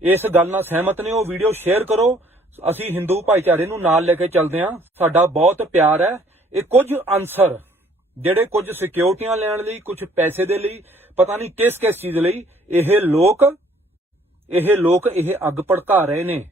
ਇਸ ਗੱਲ ਨਾਲ ਸਹਿਮਤ ਨੇ ਉਹ ਵੀਡੀਓ ਸ਼ੇਅਰ ਕਰੋ। ਅਸੀਂ ਹਿੰਦੂ ਭਾਈਚਾਰੇ ਨੂੰ ਨਾਲ ਲੈ ਕੇ ਚੱਲਦੇ ਹਾਂ, ਸਾਡਾ ਬਹੁਤ ਪਿਆਰ ਹੈ। ਇਹ ਕੁਝ ਅਨਸਰ ਜਿਹੜੇ ਕੁਝ ਸਿਕਿਉਰਟੀਆਂ ਲੈਣ ਲਈ, ਕੁਝ ਪੈਸੇ ਦੇ ਲਈ, ਪਤਾ ਨਹੀਂ ਕਿਸ ਚੀਜ਼ ਲਈ ਇਹ ਲੋਕ ਇਹ ਅੱਗ ਭੜਕਾ ਰਹੇ ਨੇ।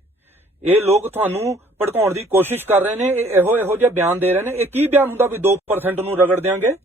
ਇਹ ਲੋਕ ਤੁਹਾਨੂੰ ਭੜਕਾਉਣ ਦੀ ਕੋਸ਼ਿਸ਼ ਕਰ ਰਹੇ ਨੇ। ਇਹ ਇਹੋ ਜਿਹੇ ਬਿਆਨ ਦੇ ਰਹੇ ਨੇ। ਇਹ ਕੀ ਬਿਆਨ ਹੁੰਦਾ ਵੀ 2% ਨੂੰ ਰਗੜ ਦਿਆਂਗੇ?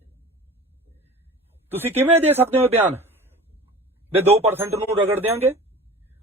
ਤੁਸੀਂ ਕਿਵੇਂ ਦੇ ਸਕਦੇ ਹੋ ਬਿਆਨ ਵੀ 2% ਨੂੰ ਰਗੜ ਦਿਆਂਗੇ?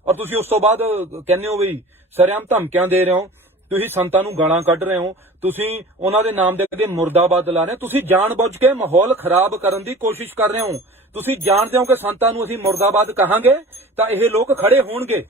ਔਰ ਤੁਸੀਂ ਉਸ ਤੋਂ ਬਾਅਦ ਕਹਿੰਦੇ ਹੋ ਵੀ ਸਰੇਆਮ ਧਮਕੀਆਂ ਦੇ ਰਹੇ ਹੋ। ਤੁਸੀਂ ਸੰਤਾਂ ਨੂੰ ਗਾਲਾਂ ਕੱਢ ਰਹੇ ਹੋ, ਤੁਸੀਂ ਉਹਨਾਂ ਦੇ ਨਾਮ ਦੇ ਅੱਗੇ ਮੁਰਦਾਬਾਦ ਲਾ ਰਹੇ ਹੋ, ਤੁਸੀਂ ਜਾਣਬੁੱਝ ਕੇ ਮਾਹੌਲ ਖਰਾਬ ਕਰਨ ਦੀ ਕੋਸ਼ਿਸ਼ ਕਰ ਰਹੇ ਹੋ। ਤੁਸੀਂ ਜਾਣਦੇ ਹੋ ਕਿ ਸੰਤਾਂ ਨੂੰ ਅਸੀਂ ਮੁਰਦਾਬਾਦ ਕਹਾਂਗੇ ਤਾਂ ਇਹ ਲੋਕ ਖੜੇ ਹੋਣਗੇ।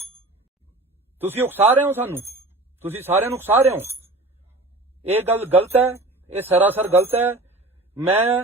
ਤੁਸੀਂ ਉਕਸਾ ਰਹੇ ਹੋ ਸਾਨੂੰ, ਤੁਸੀਂ ਸਾਰਿਆਂ ਨੂੰ ਉਕਸਾ ਰਹੇ ਹੋ। ਇਹ ਗੱਲ ਗਲਤ ਹੈ, ਇਹ ਸਰਾਸਰ ਗਲਤ ਹੈ। ਮੈਂ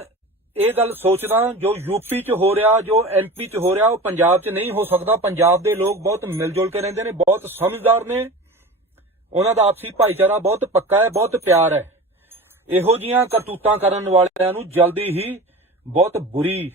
ਇਹ ਗੱਲ ਸੋਚਦਾ ਜੋ ਯੂਪੀ 'ਚ ਹੋ ਰਿਹਾ, ਜੋ ਐਮਪੀ 'ਚ ਹੋ ਰਿਹਾ, ਉਹ ਪੰਜਾਬ 'ਚ ਨਹੀਂ ਹੋ ਸਕਦਾ। ਪੰਜਾਬ ਦੇ ਲੋਕ ਬਹੁਤ ਮਿਲ ਜੁਲ ਕੇ ਰਹਿੰਦੇ ਨੇ, ਬਹੁਤ ਸਮਝਦਾਰ ਨੇ, ਉਹਨਾਂ ਦਾ ਆਪਸੀ ਭਾਈਚਾਰਾ ਬਹੁਤ ਪੱਕਾ ਹੈ, ਬਹੁਤ ਪਿਆਰ ਹੈ। ਇਹੋ ਜਿਹੀਆਂ ਕਰਤੂਤਾਂ ਕਰਨ ਵਾਲਿਆਂ ਨੂੰ ਜਲਦੀ ਹੀ ਬਹੁਤ ਬੁਰੀ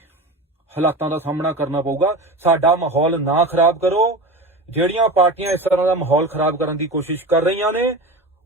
ਹਾਲਾਤਾਂ ਦਾ ਸਾਹਮਣਾ ਕਰਨਾ ਪਊਗਾ। ਸਾਡਾ ਮਾਹੌਲ ਨਾ ਖਰਾਬ ਕਰੋ। ਜਿਹੜੀਆਂ ਪਾਰਟੀਆਂ ਇਸ ਤਰ੍ਹਾਂ ਦਾ ਮਾਹੌਲ ਖਰਾਬ ਕਰਨ ਦੀ ਕੋਸ਼ਿਸ਼ ਕਰ ਰਹੀਆਂ ਨੇ,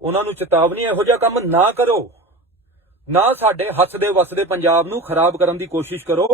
ਉਹਨਾਂ ਨੂੰ ਚੇਤਾਵਨੀ, ਇਹੋ ਜਿਹਾ ਕੰਮ ਨਾ ਕਰੋ। ਨਾ ਸਾਡੇ ਹੱਸਦੇ ਵਸਦੇ ਪੰਜਾਬ ਨੂੰ ਖਰਾਬ ਕਰਨ ਦੀ ਕੋਸ਼ਿਸ਼ ਕਰੋ।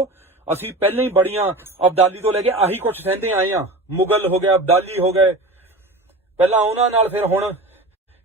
ਅਸੀਂ ਪਹਿਲਾਂ ਹੀ ਬੜੀਆਂ ਅਬਦਾਲੀ ਤੋਂ ਲੈ ਕੇ ਆਹੀ ਕੁਝ ਸਹਿੰਦੇ ਆਏ ਆ। ਮੁਗਲ ਹੋ ਗਿਆ, ਅਬਦਾਲੀ ਹੋ ਗਏ, ਪਹਿਲਾਂ ਉਹਨਾਂ ਨਾਲ,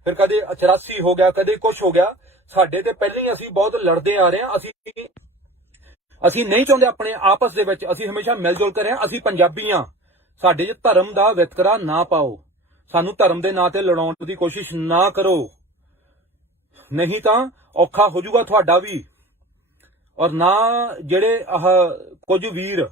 ਫਿਰ ਕਦੇ 84 ਹੋ ਗਿਆ, ਕਦੇ ਕੁਝ ਹੋ ਗਿਆ। ਸਾਡੇ ਤੇ ਪਹਿਲਾਂ ਹੀ ਅਸੀਂ ਬਹੁਤ ਲੜਦੇ ਆ ਰਹੇ ਹਾਂ। ਅਸੀਂ ਨਹੀਂ ਚਾਹੁੰਦੇ ਆਪਣੇ ਆਪਸ ਦੇ ਵਿੱਚ, ਅਸੀਂ ਹਮੇਸ਼ਾ ਮਿਲ ਜੁਲ ਕੇ ਰਹੇ ਹਾਂ। ਅਸੀਂ ਪੰਜਾਬੀ ਹਾਂ। ਸਾਡੇ 'ਚ ਧਰਮ ਦਾ ਵਿਤਕਰਾ ਨਾ ਪਾਓ। ਸਾਨੂੰ ਧਰਮ ਦੇ ਨਾਂ ਤੇ ਲੜਾਉਣ ਦੀ ਕੋਸ਼ਿਸ਼ ਨਾ ਕਰੋ, ਨਹੀਂ ਤਾਂ ਔਖਾ ਹੋ ਜਾਊਗਾ ਤੁਹਾਡਾ ਵੀ। ਔਰ ਨਾ ਜਿਹੜੇ ਕੁਝ ਵੀਰ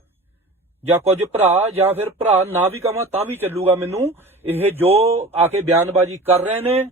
ਜਾਂ ਕੁਝ ਭਰਾ, ਜਾਂ ਫਿਰ ਭਰਾ ਨਾ ਵੀ ਕਵਾਂ ਤਾਂ ਵੀ ਚੱਲੂਗਾ ਮੈਨੂੰ, ਇਹ ਜੋ ਆ ਕੇ ਬਿਆਨਬਾਜ਼ੀ ਕਰ ਰਹੇ ਨੇ,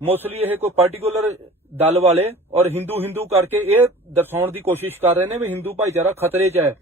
ਮੋਸਟਲੀ ਇਹ ਕੋਈ ਪਾਰਟਿਕੂਲਰ ਦਲ ਵਾਲੇ ਔਰ ਹਿੰਦੂ ਕਰਕੇ ਇਹ ਦਰਸਾਉਣ ਦੀ ਕੋਸ਼ਿਸ਼ ਕਰ ਰਹੇ ਨੇ ਵੀ ਹਿੰਦੂ ਭਾਈਚਾਰਾ ਖਤਰੇ 'ਚ ਹੈ।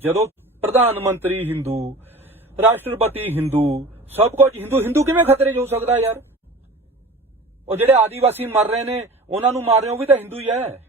ਜਦੋਂ ਪ੍ਰਧਾਨ ਮੰਤਰੀ ਹਿੰਦੂ, ਰਾਸ਼ਟਰਪਤੀ ਹਿੰਦੂ, ਸਭ ਕੁਝ ਹਿੰਦੂ ਕਿਵੇਂ ਖਤਰੇ 'ਚ ਹੋ ਸਕਦਾ ਯਾਰ? ਉਹ ਜਿਹੜੇ ਆਦੀਵਾਸੀ ਮਰ ਰਹੇ ਨੇ, ਉਹਨਾਂ ਨੂੰ ਮਾਰ ਰਹੇ ਹੋ ਵੀ ਤਾਂ ਹਿੰਦੂ ਹੀ ਹੈ,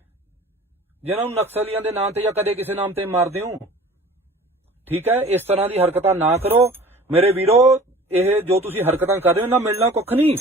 ਜਿਹਨਾਂ ਨੂੰ ਨਕਸਲੀਆਂ ਦੇ ਨਾਂ ਤੇ ਜਾਂ ਕਦੇ ਕਿਸੇ ਨਾਮ ਤੇ ਮਾਰਦੇ ਹੋ। ਠੀਕ ਹੈ, ਇਸ ਤਰ੍ਹਾਂ ਦੀ ਹਰਕਤਾਂ ਨਾ ਕਰੋ ਮੇਰੇ ਵੀਰੋ। ਇਹ ਜੋ ਤੁਸੀਂ ਹਰਕਤਾਂ ਕਰ ਰਹੇ ਹੋ ਨਾ, ਮਿਲਣਾ ਕੁੱਖ ਨਹੀਂ।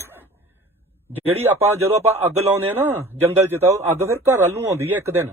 ਜਿਹੜੀ ਜਦੋਂ ਆਪਾਂ ਅੱਗ ਲਾਉਂਦੇ ਆ ਨਾ ਜੰਗਲ 'ਚ, ਤਾਂ ਅੱਗ ਫਿਰ ਘਰ ਵੱਲ ਨੂੰ ਆਉਂਦੀ ਹੈ ਇੱਕ ਦਿਨ।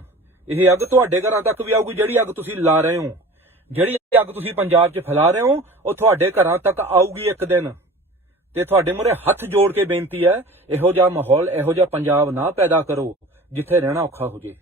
ਇਹ ਅੱਗ ਤੁਹਾਡੇ ਘਰਾਂ ਤੱਕ ਵੀ ਆਊਗੀ। ਜਿਹੜੀ ਅੱਗ ਤੁਸੀਂ ਲਾ ਰਹੇ ਹੋ, ਜਿਹੜੀ ਅੱਗ ਤੁਸੀਂ ਪੰਜਾਬ 'ਚ ਫੈਲਾ ਰਹੇ ਹੋ, ਉਹ ਤੁਹਾਡੇ ਘਰਾਂ ਤੱਕ ਆਊਗੀ ਇੱਕ ਦਿਨ। ਤੇ ਤੁਹਾਡੇ ਮੂਹਰੇ ਹੱਥ ਜੋੜ ਕੇ ਬੇਨਤੀ ਹੈ, ਇਹੋ ਜਿਹਾ ਮਾਹੌਲ, ਇਹੋ ਜਿਹਾ ਪੰਜਾਬ ਨਾ ਪੈਦਾ ਕਰੋ ਜਿੱਥੇ ਰਹਿਣਾ ਔਖਾ ਹੋ ਜੇ।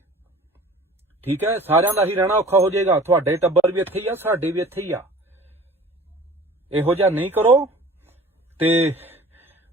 ਠੀਕ ਹੈ, ਸਾਰਿਆਂ ਦਾ ਹੀ ਰਹਿਣਾ ਔਖਾ ਹੋ ਜਾਏਗਾ। ਤੁਹਾਡੇ ਟੱਬਰ ਵੀ ਇੱਥੇ ਹੀ ਆ, ਸਾਡੇ ਵੀ ਇੱਥੇ ਹੀ ਆ। ਇਹੋ ਜਿਹਾ ਨਹੀਂ ਕਰੋ। ਤੇ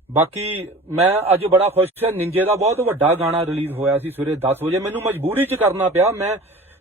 ਬਾਕੀ ਮੈਂ ਅੱਜ ਬੜਾ ਖੁਸ਼ ਹਾਂ, ਨਿੰਜੇ ਦਾ ਬਹੁਤ ਵੱਡਾ ਗਾਣਾ ਰਿਲੀਜ਼ ਹੋਇਆ ਸੀ ਸਵੇਰੇ 10 ਵਜੇ। ਮੈਨੂੰ ਮਜਬੂਰੀ 'ਚ ਕਰਨਾ ਪਿਆ, ਮੈਂ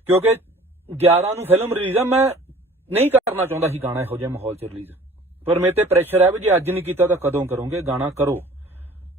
ਕਿਉਂਕਿ 11 ਨੂੰ ਫਿਲਮ ਰਿਲੀਜ਼ ਆ। ਮੈਂ ਨਹੀਂ ਕਰਨਾ ਚਾਹੁੰਦਾ ਸੀ ਗਾਣਾ ਇਹੋ ਜਿਹੇ ਮਾਹੌਲ 'ਚ ਰਿਲੀਜ਼, ਪਰ ਮੇਰੇ ਤੇ ਪ੍ਰੈਸ਼ਰ ਹੈ ਵੀ ਜੇ ਅੱਜ ਨਹੀਂ ਕੀਤਾ ਤਾਂ ਕਦੋਂ ਕਰੋਗੇ? ਗਾਣਾ ਕਰੋ,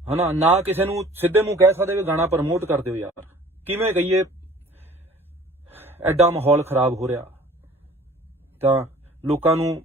ਹਨਾ। ਨਾ ਕਿਸੇ ਨੂੰ ਸਿੱਧੇ ਮੂੰਹ ਕਹਿ ਸਕਦੇ ਵੀ ਗਾਣਾ ਪ੍ਰਮੋਟ ਕਰ ਦਿਓ ਯਾਰ। ਕਿਵੇਂ ਕਹੀਏ, ਐਡਾ ਮਾਹੌਲ ਖਰਾਬ ਹੋ ਰਿਹਾ ਤਾਂ ਲੋਕਾਂ ਨੂੰ।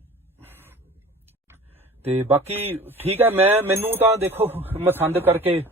ਤੇ ਬਾਕੀ ਠੀਕ ਹੈ, ਮੈਨੂੰ ਤਾਂ ਦੇਖੋ ਪਸੰਦ ਕਰਕੇ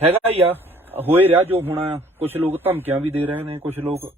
ਹੈਗਾ ਹੀ ਆ, ਹੋਏ ਰਿਹਾ ਜੋ ਹੋਣਾ। ਕੁਝ ਲੋਕ ਧਮਕੀਆਂ ਵੀ ਦੇ ਰਹੇ ਨੇ, ਕੁਝ ਲੋਕ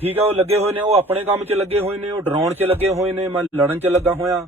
ਠੀਕ ਹੈ ਉਹ ਲੱਗੇ ਹੋਏ ਨੇ, ਉਹ ਆਪਣੇ ਕੰਮ 'ਚ ਲੱਗੇ ਹੋਏ ਨੇ, ਉਹ ਡਰਾਉਣ 'ਚ ਲੱਗੇ ਹੋਏ ਨੇ। ਮੈਂ ਲੜਨ 'ਚ ਲੱਗਾ ਹੋਇਆ,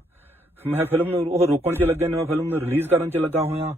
ਮੈਂ ਫਿਲਮ ਨੂੰ ਉਹ ਰੋਕਣ 'ਚ ਲੱਗੇ ਨੇ, ਮੈਂ ਫਿਲਮ ਨੂੰ ਰਿਲੀਜ਼ ਕਰਨ 'ਚ ਲੱਗਾ ਹੋਇਆ।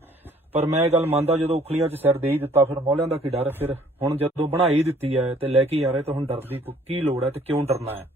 ਪਰ ਮੈਂ ਇਹ ਗੱਲ ਮੰਨਦਾ, ਜਦੋਂ ਉਖਲੀਆਂ 'ਚ ਸਿਰ ਦੇ ਹੀ ਦਿੱਤਾ, ਫਿਰ ਮੌਲਿਆਂ ਦਾ ਕੀ ਡਰ। ਫਿਰ ਹੁਣ ਜਦੋਂ ਬਣਾਈ ਦਿੱਤੀ ਹੈ ਤੇ ਲੈ ਕੇ ਆ ਰਹੇ, ਤਾਂ ਹੁਣ ਡਰ ਦੀ ਕੀ ਲੋੜ ਹੈ ਤੇ ਕਿਉਂ ਡਰਨਾ ਹੈ?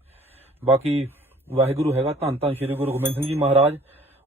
ਬਾਕੀ ਵਾਹਿਗੁਰੂ ਹੈਗਾ, ਧੰਨ ਧੰਨ ਸ਼੍ਰੀ ਗੁਰੂ ਗੋਬਿੰਦ ਸਿੰਘ ਜੀ ਮਹਾਰਾਜ,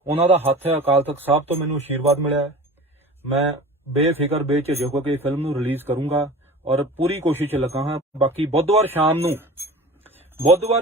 ਉਹਨਾਂ ਦਾ ਹੱਥ ਹੈ। ਅਕਾਲ ਤਖਤ ਸਾਹਿਬ ਤੋਂ ਮੈਨੂੰ ਆਸ਼ੀਰਵਾਦ ਮਿਲਿਆ ਹੈ। ਮੈਂ ਬੇਫਿਕਰ ਬੇਝਿਜਕ ਹੋ ਕੇ ਫਿਲਮ ਨੂੰ ਰਿਲੀਜ਼ ਕਰੂੰਗਾ ਔਰ ਪੂਰੀ ਕੋਸ਼ਿਸ਼ ਲੱਗਾ ਹਾਂ। ਬਾਕੀ ਬੁੱਧਵਾਰ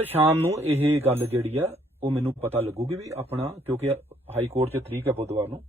ਸ਼ਾਮ ਨੂੰ ਇਹ ਗੱਲ ਜਿਹੜੀ ਆ ਉਹ ਮੈਨੂੰ ਪਤਾ ਲੱਗੂਗੀ ਵੀ ਆਪਣਾ, ਕਿਉਂਕਿ ਹਾਈ ਕੋਰਟ 'ਚ ਤਰੀਕ ਹੈ ਬੁੱਧਵਾਰ ਨੂੰ।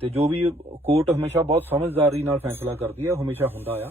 ਤੇ ਜੋ ਵੀ ਕੋਰਟ ਹਮੇਸ਼ਾ ਬਹੁਤ ਸਮਝਦਾਰੀ ਨਾਲ ਫੈਸਲਾ ਕਰਦੀ ਹੈ, ਹਮੇਸ਼ਾ ਹੁੰਦਾ ਆ।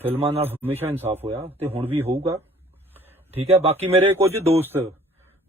ਫਿਲਮਾਂ ਨਾਲ ਹਮੇਸ਼ਾ ਇਨਸਾਫ ਹੋਇਆ ਤੇ ਹੁਣ ਵੀ ਹੋਊਗਾ। ਠੀਕ ਹੈ, ਬਾਕੀ ਮੇਰੇ ਕੁਝ ਦੋਸਤ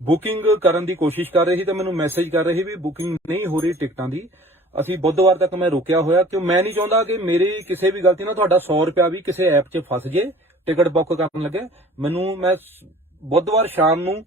ਬੁਕਿੰਗ ਕਰਨ ਦੀ ਕੋਸ਼ਿਸ਼ ਕਰ ਰਹੇ ਸੀ ਤੇ ਮੈਨੂੰ ਮੈਸੇਜ ਕਰ ਰਹੇ ਸੀ ਵੀ ਬੁਕਿੰਗ ਨਹੀਂ ਹੋ ਰਹੀ ਟਿਕਟਾਂ ਦੀ। ਅਸੀਂ ਬੁੱਧਵਾਰ ਤੱਕ ਮੈਂ ਰੁਕਿਆ ਹੋਇਆ, ਕਿਉਂ ਮੈਂ ਨਹੀਂ ਚਾਹੁੰਦਾ ਕਿ ਮੇਰੀ ਕਿਸੇ ਵੀ ਗਲਤੀ ਨਾਲ ਤੁਹਾਡਾ 100 ਰੁਪਇਆ ਵੀ ਕਿਸੇ ਐਪ 'ਚ ਫਸ ਜੇ ਟਿਕਟ ਬੁੱਕ ਕਰਨ ਲੱਗੇ। ਮੈਂ ਬੁੱਧਵਾਰ ਸ਼ਾਮ ਨੂੰ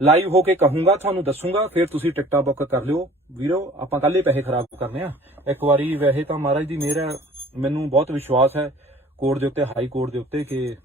ਲਾਈਵ ਹੋ ਕੇ ਕਹੂੰਗਾ, ਤੁਹਾਨੂੰ ਦੱਸੂਗਾ, ਫਿਰ ਤੁਸੀਂ ਟਿਕਟਾਂ ਬੁੱਕ ਕਰ ਲਿਓ ਵੀਰੋ। ਆਪਾਂ ਕੱਲ ਹੀ ਪੈਸੇ ਖਰਾਬ ਕਰਨੇ ਆ ਇੱਕ ਵਾਰੀ। ਵੈਸੇ ਤਾਂ ਮਹਾਰਾਜ ਦੀ ਮਿਹਰ ਹੈ, ਮੈਨੂੰ ਬਹੁਤ ਵਿਸ਼ਵਾਸ ਹੈ ਕੋਰਟ ਦੇ ਉੱਤੇ, ਹਾਈ ਕੋਰਟ ਦੇ ਉੱਤੇ, ਕਿ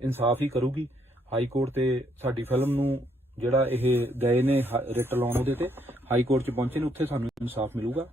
ਇਨਸਾਫ ਹੀ ਕਰੂਗੀ ਹਾਈ ਕੋਰਟ। ਤੇ ਸਾਡੀ ਫਿਲਮ ਨੂੰ ਜਿਹੜਾ ਇਹ ਗਏ ਨੇ ਰਿਟ ਲਾਉਣ, ਉਹਦੇ ਤੇ ਹਾਈ ਕੋਰਟ 'ਚ ਪਹੁੰਚੇ ਨੇ, ਉੱਥੇ ਸਾਨੂੰ ਇਨਸਾਫ ਮਿਲੂਗਾ।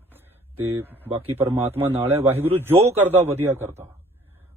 ਤੇ ਬਾਕੀ ਪਰਮਾਤਮਾ ਨਾਲ ਹੈ, ਵਾਹਿਗੁਰੂ ਜੋ ਕਰਦਾ ਵਧੀਆ ਕਰਦਾ।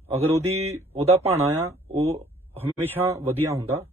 ਅਗਰ ਉਹਦਾ ਭਾਣਾ ਆ, ਉਹ ਹਮੇਸ਼ਾ ਵਧੀਆ ਹੁੰਦਾ।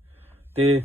ਤੇ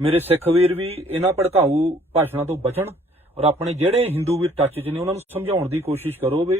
ਮੇਰੇ ਸਿੱਖ ਵੀਰ ਵੀ ਇਹਨਾਂ ਭੜਕਾਊ ਭਾਸ਼ਣਾਂ ਤੋਂ ਬਚਣ ਔਰ ਆਪਣੇ ਜਿਹੜੇ ਹਿੰਦੂ ਵੀਰ ਟੱਚ 'ਚ ਨੇ ਉਹਨਾਂ ਨੂੰ ਸਮਝਾਉਣ ਦੀ ਕੋਸ਼ਿਸ਼ ਕਰੋ ਵੀ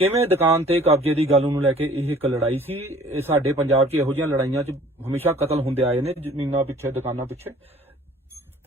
ਕਿਵੇਂ ਦੁਕਾਨ ਤੇ ਕਬਜ਼ੇ ਦੀ ਗੱਲ ਨੂੰ ਲੈ ਕੇ ਇਹ ਇੱਕ ਲੜਾਈ ਸੀ। ਇਹ ਸਾਡੇ ਪੰਜਾਬ 'ਚ ਇਹੋ ਜਿਹੀਆਂ ਲੜਾਈਆਂ 'ਚ ਹਮੇਸ਼ਾ ਕਤਲ ਹੁੰਦੇ ਆਏ ਨੇ, ਜ਼ਮੀਨਾਂ ਪਿੱਛੇ, ਦੁਕਾਨਾਂ ਪਿੱਛੇ।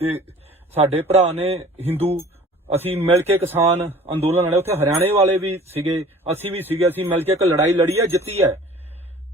ਤੇ ਸਾਡੇ ਭਰਾ ਨੇ ਹਿੰਦੂ, ਅਸੀਂ ਮਿਲ ਕੇ ਕਿਸਾਨ ਅੰਦੋਲਨ ਵਾਲੇ, ਉੱਥੇ ਹਰਿਆਣੇ ਵਾਲੇ ਵੀ ਸੀਗੇ, ਅਸੀਂ ਵੀ ਸੀਗੇ, ਅਸੀਂ ਮਿਲ ਕੇ ਇੱਕ ਲੜਾਈ ਲੜੀ ਹੈ, ਜਿੱਤੀ ਹੈ।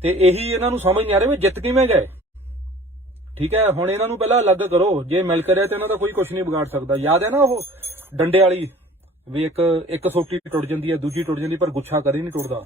ਤੇ ਇਹੀ ਇਹਨਾਂ ਨੂੰ ਸਮਝ ਨਹੀਂ ਆ ਰਿਹਾ ਵੀ ਜਿੱਤ ਕਿਵੇਂ ਗਏ। ਠੀਕ ਹੈ, ਹੁਣ ਇਹਨਾਂ ਨੂੰ ਪਹਿਲਾਂ ਅਲੱਗ ਕਰੋ। ਜੇ ਮਿਲ ਕੇ ਰਹੇ ਤੇ ਇਹਨਾਂ ਦਾ ਕੋਈ ਕੁਝ ਨਹੀਂ ਵਿਗਾੜ ਸਕਦਾ। ਯਾਦ ਹੈ ਨਾ ਉਹ ਡੰਡੇ ਵਾਲੀ ਵੀ ਇੱਕ ਸੋਟੀ ਟੁੱਟ ਜਾਂਦੀ ਹੈ, ਦੂਜੀ ਟੁੱਟ ਜਾਂਦੀ, ਪਰ ਗੁੱਛਾ ਕਦੇ ਨਹੀਂ ਟੁੱਟਦਾ।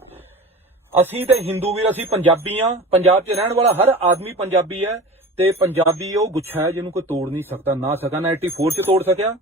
ਅਸੀਂ ਤੇ ਹਿੰਦੂ ਵੀਰ, ਅਸੀਂ ਪੰਜਾਬੀ ਆ। ਪੰਜਾਬ 'ਚ ਰਹਿਣ ਵਾਲਾ ਹਰ ਆਦਮੀ ਪੰਜਾਬੀ ਹੈ, ਤੇ ਪੰਜਾਬੀ ਉਹ ਗੁੱਛਾ ਹੈ ਜਿਹਨੂੰ ਕੋਈ ਤੋੜ ਨਹੀਂ ਸਕਦਾ। ਨਾ 84 'ਚ ਤੋੜ ਸਕਿਆ,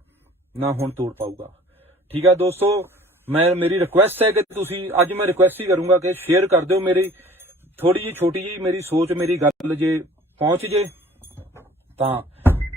ਨਾ ਹੁਣ ਤੋੜ ਪਾਊਗਾ। ਠੀਕ ਹੈ ਦੋਸਤੋ, ਮੇਰੀ ਰਿਕੁਐਸਟ ਹੈ ਕਿ ਤੁਸੀਂ, ਅੱਜ ਮੈਂ ਰਿਕੁਐਸਟ ਹੀ ਕਰੂੰਗਾ ਕਿ ਸ਼ੇਅਰ ਕਰ ਦਿਓ। ਮੇਰੀ ਥੋੜੀ ਜਿਹੀ ਛੋਟੀ ਜਿਹੀ ਮੇਰੀ ਸੋਚ, ਮੇਰੀ ਗੱਲ ਜੇ ਪਹੁੰਚ ਜੇ ਤਾਂ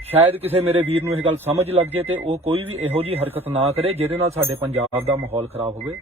ਸ਼ਾਇਦ ਕਿਸੇ ਮੇਰੇ ਵੀਰ ਨੂੰ ਇਹ ਗੱਲ ਸਮਝ ਲੱਗ ਜੇ ਤੇ ਉਹ ਕੋਈ ਵੀ ਇਹੋ ਜਿਹੀ ਹਰਕਤ ਨਾ ਕਰੇ ਜਿਹਦੇ ਨਾਲ ਸਾਡੇ ਪੰਜਾਬ ਦਾ ਮਾਹੌਲ ਖਰਾਬ ਹੋਵੇ।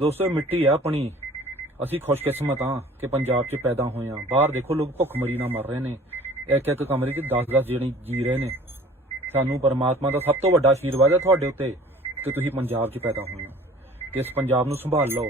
ਦੋਸਤੋ, ਇਹ ਮਿੱਟੀ ਆ ਆਪਣੀ, ਅਸੀਂ ਖੁਸ਼ਕਿਸਮਤ ਹਾਂ ਕਿ ਪੰਜਾਬ 'ਚ ਪੈਦਾ ਹੋਏ ਹਾਂ। ਬਾਹਰ ਦੇਖੋ ਲੋਕ ਭੁੱਖਮਰੀ ਨਾਲ ਮਰ ਰਹੇ ਨੇ, ਇੱਕ ਕਮਰੇ 'ਚ 10-10 ਜਣੇ ਜੀ ਰਹੇ ਨੇ। ਸਾਨੂੰ ਪਰਮਾਤਮਾ ਦਾ ਸਭ ਤੋਂ ਵੱਡਾ ਆਸ਼ੀਰਵਾਦ ਹੈ ਤੁਹਾਡੇ ਉੱਤੇ ਕਿ ਤੁਸੀਂ ਪੰਜਾਬ 'ਚ ਪੈਦਾ ਹੋਏ ਹੋ। ਤੇ ਇਸ ਪੰਜਾਬ ਨੂੰ ਸੰਭਾਲ ਲਓ,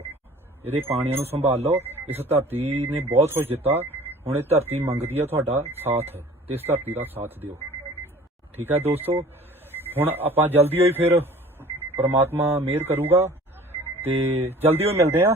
ਇਹਦੇ ਪਾਣੀਆਂ ਨੂੰ ਸੰਭਾਲ ਲਓ। ਇਸ ਧਰਤੀ ਨੇ ਬਹੁਤ ਕੁਝ ਦਿੱਤਾ, ਹੁਣ ਇਹ ਧਰਤੀ ਮੰਗਦੀ ਆ ਤੁਹਾਡਾ ਸਾਥ, ਤੇ ਇਸ ਧਰਤੀ ਦਾ ਸਾਥ ਦਿਓ। ਠੀਕ ਹੈ ਦੋਸਤੋ, ਹੁਣ ਆਪਾਂ ਜਲਦੀ ਹੋਈ ਫਿਰ ਪਰਮਾਤਮਾ ਮਿਹਰ ਕਰੂਗਾ ਤੇ ਜਲਦੀ ਹੋਈ ਮਿਲਦੇ ਆ।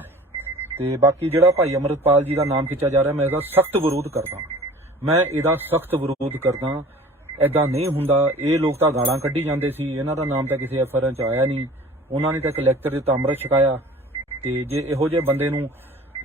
ਤੇ ਬਾਕੀ ਜਿਹੜਾ ਭਾਈ ਅਮਰਤਪਾਲ ਜੀ ਦਾ ਨਾਮ ਖਿੱਚਿਆ ਜਾ ਰਿਹਾ, ਮੈਂ ਇਹਦਾ ਸਖਤ ਵਿਰੋਧ ਕਰਦਾ। ਮੈਂ ਇਹਦਾ ਸਖਤ ਵਿਰੋਧ ਕਰਦਾ। ਐਦਾਂ ਨਹੀਂ ਹੁੰਦਾ। ਇਹ ਲੋਕ ਤਾਂ ਗਾਲਾਂ ਕੱਢੀ ਜਾਂਦੇ ਸੀ, ਇਹਨਾਂ ਦਾ ਨਾਮ ਤਾਂ ਕਿਸੇ ਐਫਆਰ 'ਚ ਆਇਆ ਨਹੀਂ। ਉਹਨਾਂ ਨੇ ਤਾਂ ਇੱਕ ਲੈਕਚਰ ਦਿੱਤਾ, ਅੰਮ੍ਰਿਤ ਛਕਾਇਆ। ਤੇ ਜੇ ਇਹੋ ਜਿਹੇ ਬੰਦੇ ਨੂੰ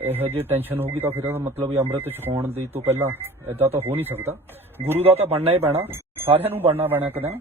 ਇਹੋ ਜਿਹੀ ਟੈਨਸ਼ਨ ਹੋਊਗੀ ਤਾਂ ਫਿਰ ਇਹਦਾ ਮਤਲਬ ਅੰਮ੍ਰਿਤ ਛਕਾਉਣ ਦੀ ਤੋਂ ਪਹਿਲਾਂ ਐਦਾਂ ਤਾਂ ਹੋ ਨਹੀਂ ਸਕਦਾ। ਗੁਰੂ ਦਾ ਤਾਂ ਬਣਨਾ ਹੀ ਪੈਣਾ, ਸਾਰਿਆਂ ਨੂੰ ਬਣਨਾ ਪੈਣਾ ਇੱਕ ਦਿਨ।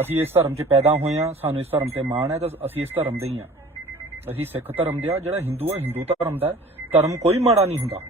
ਅਸੀਂ ਇਸ ਧਰਮ 'ਚ ਪੈਦਾ ਹੋਏ ਹਾਂ, ਸਾਨੂੰ ਇਸ ਧਰਮ ਤੇ ਮਾਣ ਹੈ, ਤਾਂ ਅਸੀਂ ਇਸ ਧਰਮ ਦੇ ਹੀ ਹਾਂ। ਅਸੀਂ ਸਿੱਖ ਧਰਮ ਦੇ ਆ। ਜਿਹੜਾ ਹਿੰਦੂ ਹੈ, ਹਿੰਦੂ ਧਰਮ ਦਾ। ਧਰਮ ਕੋਈ ਮਾੜਾ ਨਹੀਂ ਹੁੰਦਾ।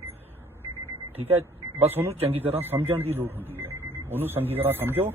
ਠੀਕ ਹੈ, ਬਸ ਉਹਨੂੰ ਚੰਗੀ ਤਰ੍ਹਾਂ ਸਮਝਣ ਦੀ ਲੋੜ ਹੁੰਦੀ ਹੈ। ਉਹਨੂੰ ਚੰਗੀ ਤਰ੍ਹਾਂ ਸਮਝੋ।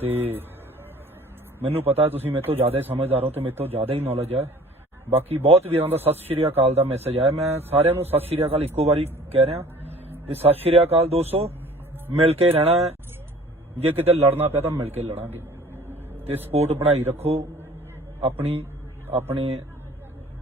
ਤੇ ਮੈਨੂੰ ਪਤਾ ਤੁਸੀਂ ਮੇਰੇ ਤੋਂ ਜ਼ਿਆਦਾ ਹੀ ਸਮਝਦਾਰ ਹੋ ਤੇ ਮੇਰੇ ਤੋਂ ਜ਼ਿਆਦਾ ਹੀ ਨੌਲੇਜ ਹੈ। ਬਾਕੀ ਬਹੁਤ ਵੀਰਾਂ ਦਾ ਸਤਿ ਸ਼੍ਰੀ ਅਕਾਲ ਦਾ ਮੈਸੇਜ ਆਇਆ। ਮੈਂ ਸਾਰਿਆਂ ਨੂੰ ਸਤਿ ਸ਼੍ਰੀ ਅਕਾਲ ਇੱਕੋ ਵਾਰੀ ਕਹਿ ਰਿਹਾ ਤੇ ਸਤਿ ਸ਼੍ਰੀ ਅਕਾਲ ਦੋਸਤੋ। ਮਿਲ ਕੇ ਰਹਿਣਾ ਹੈ, ਜੇ ਕਿਤੇ ਲੜਨਾ ਪਿਆ ਤਾਂ ਮਿਲ ਕੇ ਲੜਾਂਗੇ। ਤੇ ਸਪੋਰਟ ਬਣਾਈ ਰੱਖੋ ਆਪਣੀ। ਆਪਣੇ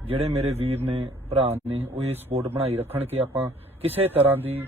ਜਿਹੜੇ ਮੇਰੇ ਵੀਰ ਨੇ, ਭਰਾ ਨੇ, ਉਹ ਇਹ ਸਪੋਰਟ ਬਣਾਈ ਰੱਖਣ ਕਿ ਆਪਾਂ ਕਿਸੇ ਤਰ੍ਹਾਂ ਦੀ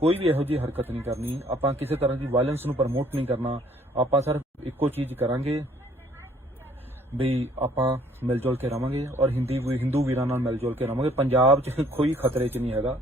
ਕੋਈ ਵੀ ਇਹੋ ਜਿਹੀ ਹਰਕਤ ਨਹੀਂ ਕਰਨੀ। ਆਪਾਂ ਕਿਸੇ ਤਰ੍ਹਾਂ ਦੀ ਵਾਇਲੈਂਸ ਨੂੰ ਪ੍ਰਮੋਟ ਨਹੀਂ ਕਰਨਾ। ਆਪਾਂ ਸਿਰਫ ਇੱਕੋ ਚੀਜ਼ ਕਰਾਂਗੇ ਵੀ ਆਪਾਂ ਮਿਲ ਜੁਲ ਕੇ ਰਵਾਂਗੇ ਔਰ ਹਿੰਦੂ ਵੀਰਾਂ ਨਾਲ ਮਿਲ ਜੁਲ ਕੇ ਰਵਾਂਗੇ। ਪੰਜਾਬ 'ਚ ਕੋਈ ਖਤਰੇ 'ਚ ਨਹੀਂ ਹੈਗਾ।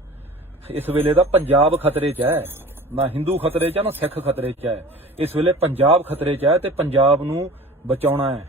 ਇਸ ਵੇਲੇ ਦਾ ਪੰਜਾਬ ਖਤਰੇ 'ਚ ਹੈ, ਨਾ ਹਿੰਦੂ ਖਤਰੇ 'ਚ ਹੈ, ਨਾ ਸਿੱਖ ਖਤਰੇ 'ਚ ਹੈ। ਇਸ ਵੇਲੇ ਪੰਜਾਬ ਖਤਰੇ 'ਚ ਹੈ ਤੇ ਪੰਜਾਬ ਨੂੰ ਬਚਾਉਣਾ ਹੈ।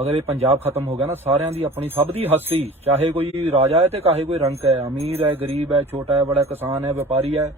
ਅਗਰ ਇਹ ਪੰਜਾਬ ਖਤਮ ਹੋ ਗਿਆ ਨਾ, ਸਾਰਿਆਂ ਦੀ ਆਪਣੀ ਸਭ ਦੀ ਹਸਤੀ, ਚਾਹੇ ਕੋਈ ਰਾਜਾ ਹੈ ਤੇ ਚਾਹੇ ਕੋਈ ਰੰਕ ਹੈ, ਅਮੀਰ ਹੈ, ਗਰੀਬ ਹੈ, ਛੋਟਾ ਹੈ, ਬੜਾ, ਕਿਸਾਨ ਹੈ, ਵਪਾਰੀ ਹੈ,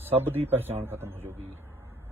ਸਭ ਦੀ ਪਹਿਚਾਣ ਖਤਮ ਹੋ ਜਾਊਗੀ।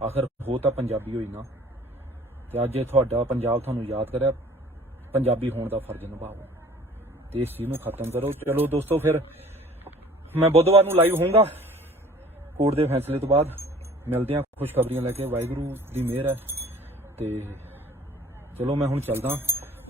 ਆਖਰ ਹੋ ਤਾਂ ਪੰਜਾਬੀ ਹੋਈ ਨਾ। ਤੇ ਅੱਜ ਇਹ ਤੁਹਾਡਾ ਪੰਜਾਬ ਤੁਹਾਨੂੰ ਯਾਦ ਕਰਿਆ, ਪੰਜਾਬੀ ਹੋਣ ਦਾ ਫਰਜ਼ ਨਿਭਾਓ ਤੇ ਇਸ ਚੀਜ਼ ਨੂੰ ਖਤਮ ਕਰੋ। ਚਲੋ ਦੋਸਤੋ, ਫਿਰ ਮੈਂ ਬੁੱਧਵਾਰ ਨੂੰ ਲਾਈਵ ਹੋਊਂਗਾ ਕੋਰਟ ਦੇ ਫੈਸਲੇ ਤੋਂ ਬਾਅਦ। ਮਿਲਦੇ ਹਾਂ ਖੁਸ਼ਖਬਰੀਆਂ ਲੈ ਕੇ। ਵਾਹਿਗੁਰੂ ਦੀ ਮਿਹਰ ਹੈ ਤੇ ਚਲੋ ਮੈਂ ਹੁਣ ਚੱਲਦਾ।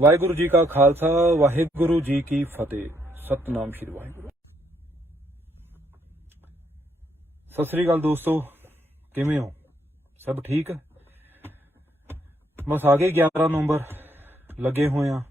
ਵਾਹਿਗੁਰੂ ਜੀ ਕਾ ਖਾਲਸਾ, ਵਾਹਿਗੁਰੂ ਜੀ ਕੀ ਫਤਿਹ। ਸਤਨਾਮ ਸ਼੍ਰੀ ਵਾਹਿਗੁਰੂ। ਸਤਿ ਸ੍ਰੀ ਅਕਾਲ ਦੋਸਤੋ, ਕਿਵੇਂ ਹੋ? ਸਭ ਠੀਕ? ਬਸ ਆ ਗਏ 11 ਨਵੰਬਰ, ਲੱਗੇ ਹੋਏ ਆ।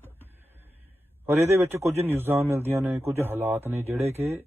ਪਰ ਇਹਦੇ ਵਿੱਚ ਕੁਝ ਨਿਊਜ਼ਾਂ ਮਿਲਦੀਆਂ ਨੇ, ਕੁਝ ਹਾਲਾਤ ਨੇ ਜਿਹੜੇ ਕਿ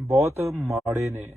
ਬਹੁਤ ਮਾੜੇ ਨੇ।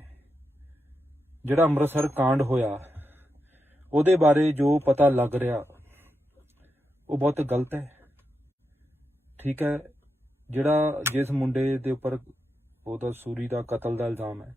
ਜਿਹੜਾ ਅੰਮ੍ਰਿਤਸਰ ਕਾਂਡ ਹੋਇਆ, ਉਹਦੇ ਬਾਰੇ ਜੋ ਪਤਾ ਲੱਗ ਰਿਹਾ ਉਹ ਬਹੁਤ ਗਲਤ ਹੈ। ਠੀਕ ਹੈ, ਜਿਹੜਾ ਜਿਸ ਮੁੰਡੇ ਦੇ ਉੱਪਰ ਉਹਦਾ ਸੂਰੀ ਦਾ ਕਤਲ ਦਾ ਇਲਜ਼ਾਮ ਹੈ,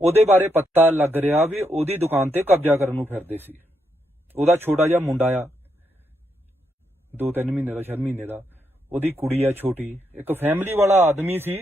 ਉਹਦੇ ਬਾਰੇ ਪਤਾ ਲੱਗ ਰਿਹਾ ਵੀ ਉਹਦੀ ਦੁਕਾਨ ਤੇ ਕਬਜ਼ਾ ਕਰਨ ਨੂੰ ਫਿਰਦੇ ਸੀ। ਉਹਦਾ ਛੋਟਾ ਜਿਹਾ ਮੁੰਡਾ ਆ, 2-3 ਮਹੀਨੇ ਦਾ, ਸ਼ਾਇਦ ਮਹੀਨੇ ਦਾ। ਉਹਦੀ ਕੁੜੀ ਆ ਛੋਟੀ। ਇੱਕ ਫੈਮਿਲੀ ਵਾਲਾ ਆਦਮੀ ਸੀ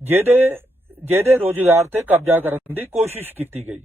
ਜਿਹਦੇ ਰੋਜ਼ਗਾਰ ਤੇ ਕਬਜ਼ਾ ਕਰਨ ਦੀ ਕੋਸ਼ਿਸ਼ ਕੀਤੀ ਗਈ।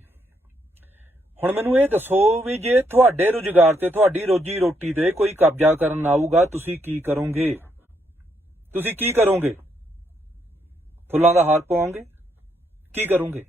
ਹੁਣ ਮੈਨੂੰ ਇਹ ਦੱਸੋ ਵੀ ਜੇ ਤੁਹਾਡੇ ਰੁਜ਼ਗਾਰ ਤੇ, ਤੁਹਾਡੀ ਰੋਜੀ ਰੋਟੀ ਤੇ ਕੋਈ ਕਬਜ਼ਾ ਕਰਨ ਆਊਗਾ, ਤੁਸੀਂ ਕੀ ਕਰੋਗੇ? ਤੁਸੀਂ ਕੀ ਕਰੋਗੇ? ਫੁੱਲਾਂ ਦਾ ਹਾਰ ਪਵਾਓਗੇ? ਕੀ ਕਰੋਗੇ?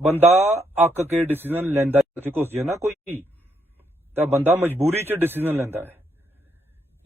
ਬੰਦਾ ਅੱਕ ਕੇ ਡਿਸੀਜਨ ਲੈਂਦਾ, ਘੁਸ ਜੇ ਨਾ ਕੋਈ, ਤਾਂ ਬੰਦਾ ਮਜਬੂਰੀ 'ਚ ਡਿਸੀਜਨ ਲੈਂਦਾ ਹੈ।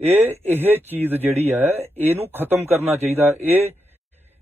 ਇਹ ਚੀਜ਼ ਜਿਹੜੀ ਹੈ, ਇਹਨੂੰ ਖਤਮ ਕਰਨਾ ਚਾਹੀਦਾ। ਇਹ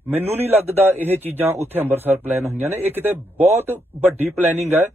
ਮੈਨੂੰ ਨਹੀਂ ਲੱਗਦਾ ਇਹ ਚੀਜ਼ਾਂ ਉੱਥੇ ਅੰਮ੍ਰਿਤਸਰ ਪਲਾਨ ਹੋਈਆਂ ਨੇ। ਇਹ ਕਿਤੇ ਬਹੁਤ ਵੱਡੀ ਪਲੈਨਿੰਗ ਹੈ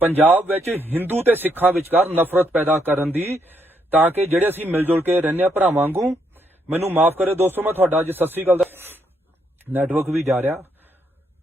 ਪੰਜਾਬ ਵਿੱਚ ਹਿੰਦੂ ਤੇ ਸਿੱਖਾਂ ਵਿਚਕਾਰ ਨਫ਼ਰਤ ਪੈਦਾ ਕਰਨ ਦੀ, ਤਾਂ ਕਿ ਜਿਹੜੇ ਅਸੀਂ ਮਿਲ ਜੁਲ ਕੇ ਰਹਿੰਦੇ ਆ ਭਰਾਵਾਂ ਵਾਂਗੂ। ਮੈਨੂੰ ਮਾਫ ਕਰਿਓ ਦੋਸਤੋ, ਮੈਂ ਤੁਹਾਡਾ ਅੱਜ ਸਤਿ ਸ੍ਰੀ ਅਕਾਲ ਦਾ ਨੈਟਵਰਕ ਵੀ ਜਾ ਰਿਹਾ।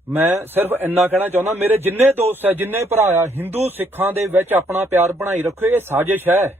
ਮੈਂ ਸਿਰਫ ਇੰਨਾ ਕਹਿਣਾ ਚਾਹੁੰਦਾ, ਮੇਰੇ ਜਿੰਨੇ ਦੋਸਤ ਹੈ, ਜਿੰਨੇ ਭਰਾ ਆ, ਹਿੰਦੂ ਸਿੱਖਾਂ ਦੇ ਵਿੱਚ ਆਪਣਾ ਪਿਆਰ ਬਣਾਈ ਰੱਖੋ। ਇਹ ਸਾਜ਼ਿਸ਼ ਹੈ,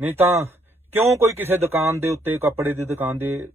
ਨਹੀਂ ਤਾਂ ਕਿਉਂ ਕੋਈ ਕਿਸੇ ਦੁਕਾਨ ਦੇ ਉੱਤੇ, ਕੱਪੜੇ ਦੀ ਦੁਕਾਨ ਦੇ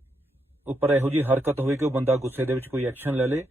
ਉੱਪਰ ਇਹੋ ਜਿਹੀ ਹਰਕਤ ਹੋਈ ਕਿ ਉਹ ਬੰਦਾ ਗੁੱਸੇ ਦੇ ਵਿੱਚ ਕੋਈ ਐਕਸ਼ਨ ਲੈ ਲੇ।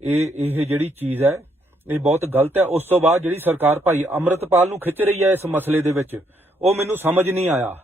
ਇਹ ਜਿਹੜੀ ਚੀਜ਼ ਹੈ ਇਹ ਬਹੁਤ ਗਲਤ ਹੈ। ਉਸ ਤੋਂ ਬਾਅਦ ਜਿਹੜੀ ਸਰਕਾਰ ਭਾਈ ਅੰਮ੍ਰਿਤਪਾਲ ਨੂੰ ਖਿੱਚ ਰਹੀ ਹੈ ਇਸ ਮਸਲੇ ਦੇ ਵਿੱਚ, ਉਹ ਮੈਨੂੰ ਸਮਝ ਨਹੀਂ ਆਇਆ।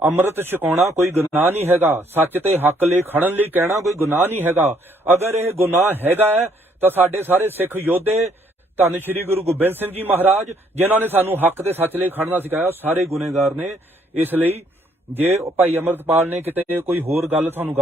ਅੰਮ੍ਰਿਤ ਛਕਾਉਣਾ ਕੋਈ ਗੁਨਾਹ ਨਹੀਂ ਹੈਗਾ, ਸੱਚ ਤੇ ਹੱਕ ਲਈ ਖੜਨ ਲਈ ਕਹਿਣਾ ਕੋਈ ਗੁਨਾਹ ਨਹੀਂ ਹੈਗਾ। ਅਗਰ ਇਹ ਗੁਨਾਹ ਹੈਗਾ ਹੈ ਤਾਂ ਸਾਡੇ ਸਾਰੇ ਸਿੱਖ ਯੋਧੇ, ਧੰਨ ਸ਼੍ਰੀ ਗੁਰੂ ਗੋਬਿੰਦ ਸਿੰਘ ਜੀ ਮਹਾਰਾਜ, ਜਿਨ੍ਹਾਂ ਨੇ ਸਾਨੂੰ ਹੱਕ ਤੇ ਸੱਚ ਲਈ ਖੜਨਾ ਸਿਖਾਇਆ, ਸਾਰੇ ਗੁਨੇਗਾਰ ਨੇ। ਇਸ ਲਈ ਜੇ ਭਾਈ ਅੰਮ੍ਰਿਤਪਾਲ ਨੇ ਕਿਤੇ ਕੋਈ ਹੋਰ ਗੱਲ ਤੁਹਾਨੂੰ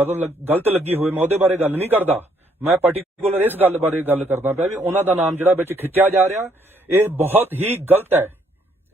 ਗਲਤ ਲੱਗੀ ਹੋਵੇ, ਮੈਂ ਉਹਦੇ ਬਾਰੇ ਗੱਲ ਨਹੀਂ ਕਰਦਾ, ਮੈਂ ਪਾਰਟਿਕੂਲਰ ਇਸ ਗੱਲ ਬਾਰੇ ਗੱਲ ਕਰਦਾ ਪਿਆ ਵੀ ਉਹਨਾਂ ਦਾ ਨਾਮ ਜਿਹੜਾ ਵਿੱਚ ਖਿੱਚਿਆ ਜਾ ਰਿਹਾ, ਇਹ ਬਹੁਤ ਹੀ ਗਲਤ ਹੈ।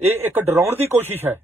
ਇਹ ਇੱਕ ਡਰਾਉਣ ਦੀ ਕੋਸ਼ਿਸ਼ ਹੈ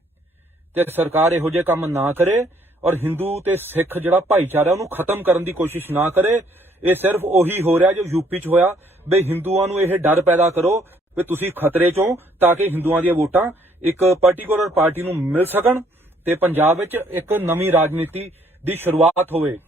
ਤੇ ਸਰਕਾਰ ਇਹੋ ਜਿਹੇ ਕੰਮ ਨਾ ਕਰੇ ਔਰ ਹਿੰਦੂ ਤੇ ਸਿੱਖ ਜਿਹੜਾ ਭਾਈਚਾਰਾ ਉਹਨੂੰ ਖਤਮ ਕਰਨ ਦੀ ਕੋਸ਼ਿਸ਼ ਨਾ ਕਰੇ। ਇਹ ਸਿਰਫ ਉਹੀ ਹੋ ਰਿਹਾ ਜੋ ਯੂਪੀ 'ਚ ਹੋਇਆ, ਬਈ ਹਿੰਦੂਆਂ ਨੂੰ ਇਹ ਡਰ ਪੈਦਾ ਕਰੋ ਵੀ ਤੁਸੀਂ ਖਤਰੇ 'ਚੋਂ, ਤਾਂ ਕਿ ਹਿੰਦੂਆਂ ਦੀਆਂ ਵੋਟਾਂ ਇੱਕ ਪਾਰਟਿਕੂਲਰ ਪਾਰਟੀ ਨੂੰ ਮਿਲ ਸਕਣ ਤੇ ਪੰਜਾਬ ਵਿੱਚ ਇੱਕ ਨਵੀਂ ਰਾਜਨੀਤੀ ਦੀ ਸ਼ੁਰੂਆਤ ਹੋਵੇ।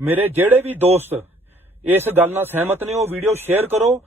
ਮੇਰੇ ਜਿਹੜੇ ਵੀ ਦੋਸਤ ਇਸ ਗੱਲ ਨਾਲ ਸਹਿਮਤ ਨੇ ਉਹ ਵੀਡੀਓ ਸ਼ੇਅਰ ਕਰੋ।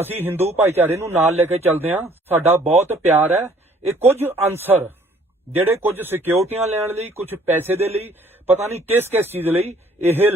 ਅਸੀਂ ਹਿੰਦੂ ਭਾਈਚਾਰੇ ਨੂੰ ਨਾਲ ਲੈ ਕੇ ਚੱਲਦੇ ਹਾਂ, ਸਾਡਾ ਬਹੁਤ ਪਿਆਰ ਹੈ। ਇਹ ਕੁਝ ਅਨਸਰ ਜਿਹੜੇ ਕੁਝ ਸਿਕਿਉਰਟੀਆਂ ਲੈਣ ਲਈ, ਕੁਝ ਪੈਸੇ ਦੇ ਲਈ, ਪਤਾ ਨਹੀਂ ਕਿਸ ਚੀਜ਼ ਲਈ ਇਹ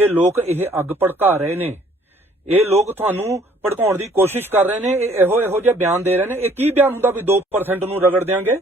ਲੋਕ ਇਹ ਅੱਗ ਭੜਕਾ ਰਹੇ ਨੇ। ਇਹ ਲੋਕ ਤੁਹਾਨੂੰ ਭੜਕਾਉਣ ਦੀ ਕੋਸ਼ਿਸ਼ ਕਰ ਰਹੇ ਨੇ। ਇਹ ਇਹੋ ਜਿਹੇ ਬਿਆਨ ਦੇ ਰਹੇ ਨੇ। ਇਹ ਕੀ ਬਿਆਨ ਹੁੰਦਾ ਵੀ 2% ਨੂੰ ਰਗੜ ਦਿਆਂਗੇ?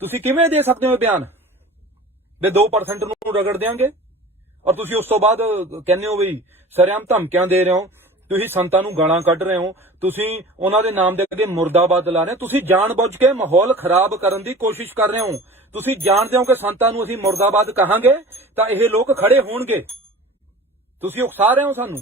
ਤੁਸੀਂ ਕਿਵੇਂ ਦੇ ਸਕਦੇ ਹੋ ਬਿਆਨ ਵੀ 2% ਨੂੰ ਰਗੜ ਦਿਆਂਗੇ? ਔਰ ਤੁਸੀਂ ਉਸ ਤੋਂ ਬਾਅਦ ਕਹਿੰਦੇ ਹੋ ਵੀ ਸਰੇਆਮ ਧਮਕੀਆਂ ਦੇ ਰਹੇ ਹੋ, ਤੁਸੀਂ ਸੰਤਾਂ ਨੂੰ ਗਾਲਾਂ ਕੱਢ ਰਹੇ ਹੋ, ਤੁਸੀਂ ਉਹਨਾਂ ਦੇ ਨਾਮ ਦੇ ਅੱਗੇ ਮੁਰਦਾਬਾਦ ਲਾ ਰਹੇ ਹੋ, ਤੁਸੀਂ ਜਾਣਬੁੱਝ ਕੇ ਮਾਹੌਲ ਖਰਾਬ ਕਰਨ ਦੀ ਕੋਸ਼ਿਸ਼ ਕਰ ਰਹੇ ਹੋ। ਤੁਸੀਂ ਜਾਣਦੇ ਹੋ ਕਿ ਸੰਤਾਂ ਨੂੰ ਅਸੀਂ ਮੁਰਦਾਬਾਦ ਕਹਾਂਗੇ ਤਾਂ ਇਹ ਲੋਕ ਖੜੇ ਹੋਣਗੇ। ਤੁਸੀਂ ਉਕਸਾ ਰਹੇ ਹੋ ਸਾਨੂੰ,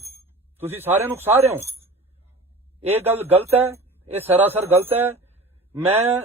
ਤੁਸੀਂ ਸਾਰਿਆਂ ਨੂੰ ਉਕਸਾ ਰਹੇ ਹੋ। ਇਹ ਗੱਲ ਗਲਤ ਹੈ, ਇਹ ਸਰਾਸਰ ਗਲਤ ਹੈ। ਮੈਂ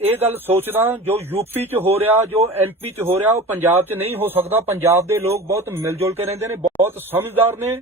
ਇਹ ਗੱਲ ਸੋਚਦਾ ਜੋ ਯੂਪੀ 'ਚ ਹੋ ਰਿਹਾ, ਜੋ ਐਮਪੀ 'ਚ ਹੋ ਰਿਹਾ, ਉਹ ਪੰਜਾਬ 'ਚ ਨਹੀਂ ਹੋ ਸਕਦਾ। ਪੰਜਾਬ ਦੇ ਲੋਕ ਬਹੁਤ ਮਿਲ ਜੁਲ ਕੇ ਰਹਿੰਦੇ ਨੇ, ਬਹੁਤ ਸਮਝਦਾਰ ਨੇ,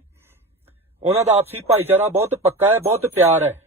ਉਹਨਾਂ ਦਾ ਆਪਸੀ ਭਾਈਚਾਰਾ ਬਹੁਤ ਪੱਕਾ ਹੈ, ਬਹੁਤ ਪਿਆਰ ਹੈ।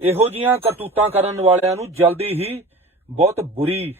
ਇਹੋ ਜੀਆਂ ਕਰਤੂਤਾਂ ਕਰਨ ਵਾਲਿਆਂ ਨੂੰ ਜਲਦੀ ਹੀ ਬਹੁਤ ਬੁਰੀ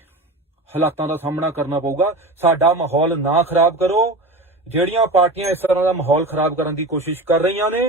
ਹਾਲਾਤਾਂ ਦਾ ਸਾਹਮਣਾ ਕਰਨਾ ਪਊਗਾ। ਸਾਡਾ ਮਾਹੌਲ ਨਾ ਖਰਾਬ ਕਰੋ। ਜਿਹੜੀਆਂ ਪਾਰਟੀਆਂ ਇਸ ਤਰ੍ਹਾਂ ਦਾ ਮਾਹੌਲ ਖਰਾਬ ਕਰਨ ਦੀ ਕੋਸ਼ਿਸ਼ ਕਰ ਰਹੀਆਂ ਨੇ,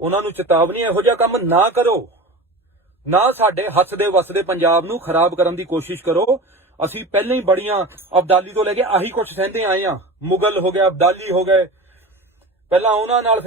ਉਹਨਾਂ ਨੂੰ ਚੇਤਾਵਨੀ, ਇਹੋ ਜਿਹਾ ਕੰਮ ਨਾ ਕਰੋ। ਨਾ ਸਾਡੇ ਹੱਸਦੇ ਵਸਦੇ ਪੰਜਾਬ ਨੂੰ ਖਰਾਬ ਕਰਨ ਦੀ ਕੋਸ਼ਿਸ਼ ਕਰੋ। ਅਸੀਂ ਪਹਿਲਾਂ ਹੀ ਬੜੀਆਂ ਅਬਦਾਲੀ ਤੋਂ ਲੈ ਕੇ ਆਹੀ ਕੁਝ ਸਹਿੰਦੇ ਆਏ ਆ। ਮੁਗਲ ਹੋ ਗਿਆ, ਅਬਦਾਲੀ ਹੋ ਗਏ, ਪਹਿਲਾਂ ਉਹਨਾਂ ਨਾਲ,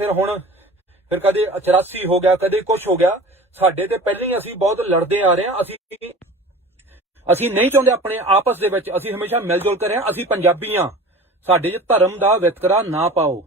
ਫਿਰ ਕਦੇ 84 ਹੋ ਗਿਆ, ਕਦੇ ਕੁਝ ਹੋ ਗਿਆ। ਸਾਡੇ ਤੇ ਪਹਿਲਾਂ ਹੀ ਅਸੀਂ ਬਹੁਤ ਲੜਦੇ ਆ ਰਹੇ ਹਾਂ। ਅਸੀਂ ਨਹੀਂ ਚਾਹੁੰਦੇ ਆਪਣੇ ਆਪਸ ਦੇ ਵਿੱਚ, ਅਸੀਂ ਹਮੇਸ਼ਾ ਮਿਲ ਜੁਲ ਕੇ ਰਹੇ ਹਾਂ। ਅਸੀਂ ਪੰਜਾਬੀ ਹਾਂ, ਸਾਡੇ 'ਚ ਧਰਮ ਦਾ ਵਿਤਕਰਾ ਨਾ ਪਾਓ।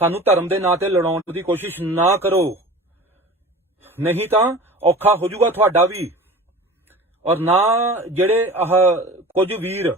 ਸਾਨੂੰ ਧਰਮ ਦੇ ਨਾਂ ਤੇ ਲੜਾਉਣ ਦੀ ਕੋਸ਼ਿਸ਼ ਨਾ ਕਰੋ, ਨਹੀਂ ਤਾਂ ਔਖਾ ਹੋ ਜਾਊਗਾ ਤੁਹਾਡਾ ਵੀ। ਔਰ ਨਾ ਜਿਹੜੇ ਕੁਝ ਵੀਰ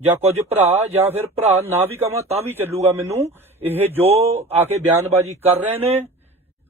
ਜਾਂ ਕੁਝ ਭਰਾ, ਜਾਂ ਫਿਰ ਭਰਾ ਨਾ ਵੀ ਕਵਾਂ ਤਾਂ ਵੀ ਚੱਲੂਗਾ ਮੈਨੂੰ, ਇਹ ਜੋ ਆ ਕੇ ਬਿਆਨਬਾਜ਼ੀ ਕਰ ਰਹੇ ਨੇ,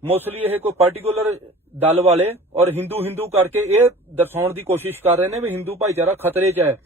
ਮੋਸਟਲੀ ਇਹ ਕੋਈ ਪਾਰਟਿਕੂਲਰ ਦਲ ਵਾਲੇ ਔਰ ਹਿੰਦੂ ਕਰਕੇ ਇਹ ਦਰਸਾਉਣ ਦੀ ਕੋਸ਼ਿਸ਼ ਕਰ ਰਹੇ ਨੇ ਵੀ ਹਿੰਦੂ ਭਾਈਚਾਰਾ ਖਤਰੇ 'ਚ ਹੈ।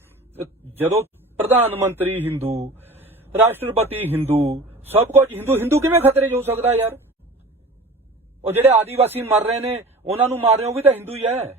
ਜਦੋਂ ਪ੍ਰਧਾਨ ਮੰਤਰੀ ਹਿੰਦੂ, ਰਾਸ਼ਟਰਪਤੀ ਹਿੰਦੂ, ਸਭ ਕੁਝ ਹਿੰਦੂ ਕਿਵੇਂ ਖਤਰੇ 'ਚ ਹੋ ਸਕਦਾ ਯਾਰ? ਉਹ ਜਿਹੜੇ ਆਦੀਵਾਸੀ ਮਰ ਰਹੇ ਨੇ ਉਹਨਾਂ ਨੂੰ ਮਾਰ ਰਹੇ ਹੋ ਵੀ ਤਾਂ ਹਿੰਦੂ ਹੀ ਹੈ,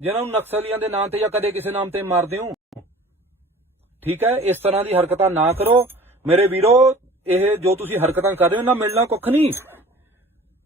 ਜਿਹਨਾਂ ਨੂੰ ਨਕਸਲੀਆਂ ਦੇ ਨਾਂ ਤੇ ਜਾਂ ਕਦੇ ਕਿਸੇ ਨਾਮ ਤੇ ਮਾਰਦੇ ਹੋ। ਠੀਕ ਹੈ, ਇਸ ਤਰ੍ਹਾਂ ਦੀ ਹਰਕਤਾਂ ਨਾ ਕਰੋ ਮੇਰੇ ਵੀਰੋ। ਇਹ ਜੋ ਤੁਸੀਂ ਹਰਕਤਾਂ ਕਰ ਰਹੇ ਹੋ ਨਾ, ਮਿਲਣਾ ਕੁੱਖ ਨਹੀਂ।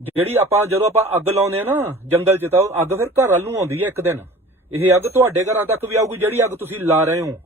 ਜਦੋਂ ਆਪਾਂ ਅੱਗ ਲਾਉਂਦੇ ਆ ਨਾ ਜੰਗਲ 'ਚ, ਤਾਂ ਅੱਗ ਫਿਰ ਘਰ ਵੱਲ ਨੂੰ ਆਉਂਦੀ ਹੈ ਇੱਕ ਦਿਨ। ਇਹ ਅੱਗ ਤੁਹਾਡੇ ਘਰਾਂ ਤੱਕ ਵੀ ਆਊਗੀ। ਜਿਹੜੀ ਅੱਗ ਤੁਸੀਂ ਲਾ ਰਹੇ ਹੋ,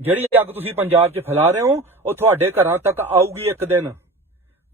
ਜਿਹੜੀ ਅੱਗ ਤੁਸੀਂ ਪੰਜਾਬ 'ਚ ਫੈਲਾ ਰਹੇ ਹੋ, ਉਹ ਤੁਹਾਡੇ ਘਰਾਂ ਤੱਕ ਆਊਗੀ ਇੱਕ ਦਿਨ।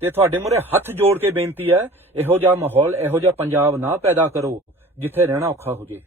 ਤੇ ਤੁਹਾਡੇ ਮੂਹਰੇ ਹੱਥ ਜੋੜ ਕੇ ਬੇਨਤੀ ਹੈ, ਇਹੋ ਜਿਹਾ ਮਾਹੌਲ, ਇਹੋ ਜਿਹਾ ਪੰਜਾਬ ਨਾ ਪੈਦਾ ਕਰੋ ਜਿੱਥੇ ਰਹਿਣਾ ਔਖਾ ਹੋ ਜੇ।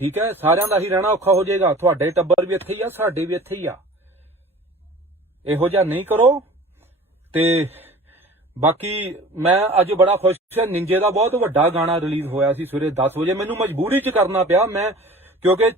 ਠੀਕ ਹੈ, ਸਾਰਿਆਂ ਦਾ ਹੀ ਰਹਿਣਾ ਔਖਾ ਹੋ ਜਾਏਗਾ। ਤੁਹਾਡੇ ਟੱਬਰ ਵੀ ਇੱਥੇ ਹੀ ਆ, ਸਾਡੇ ਵੀ ਇੱਥੇ ਹੀ ਆ। ਇਹੋ ਜਿਹਾ ਨਹੀਂ ਕਰੋ। ਤੇ ਬਾਕੀ ਮੈਂ ਅੱਜ ਬੜਾ ਖੁਸ਼ ਹਾਂ, ਨਿੰਜੇ ਦਾ ਬਹੁਤ ਵੱਡਾ ਗਾਣਾ ਰਿਲੀਜ਼ ਹੋਇਆ ਸੀ ਸਵੇਰੇ 10 ਵਜੇ। ਮੈਨੂੰ ਮਜਬੂਰੀ 'ਚ ਕਰਨਾ ਪਿਆ, ਕਿਉਂਕਿ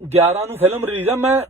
11 ਨੂੰ ਫਿਲਮ ਰਿਲੀਜ਼ ਆ। ਮੈਂ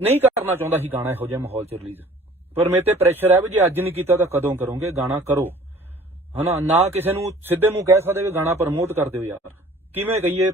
ਨਹੀਂ ਕਰਨਾ ਚਾਹੁੰਦਾ ਸੀ ਗਾਣਾ ਇਹੋ ਜਿਹੇ ਮਾਹੌਲ 'ਚ ਰਿਲੀਜ਼, ਪਰ ਮੇਰੇ ਤੇ ਪ੍ਰੈਸ਼ਰ ਹੈ ਵੀ ਜੇ ਅੱਜ ਨਹੀਂ ਕੀਤਾ ਤਾਂ ਕਦੋਂ ਕਰੋਗੇ? ਗਾਣਾ ਕਰੋ, ਹਨਾ। ਨਾ ਕਿਸੇ ਨੂੰ ਸਿੱਧੇ ਮੂੰਹ ਕਹਿ ਸਕਦੇ ਵੀ ਗਾਣਾ ਪ੍ਰਮੋਟ ਕਰ ਦਿਓ ਯਾਰ, ਕਿਵੇਂ ਕਹੀਏ?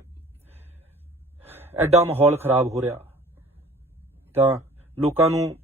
ਐਡਾ ਮਾਹੌਲ ਖਰਾਬ ਹੋ ਰਿਹਾ ਤਾਂ ਲੋਕਾਂ ਨੂੰ।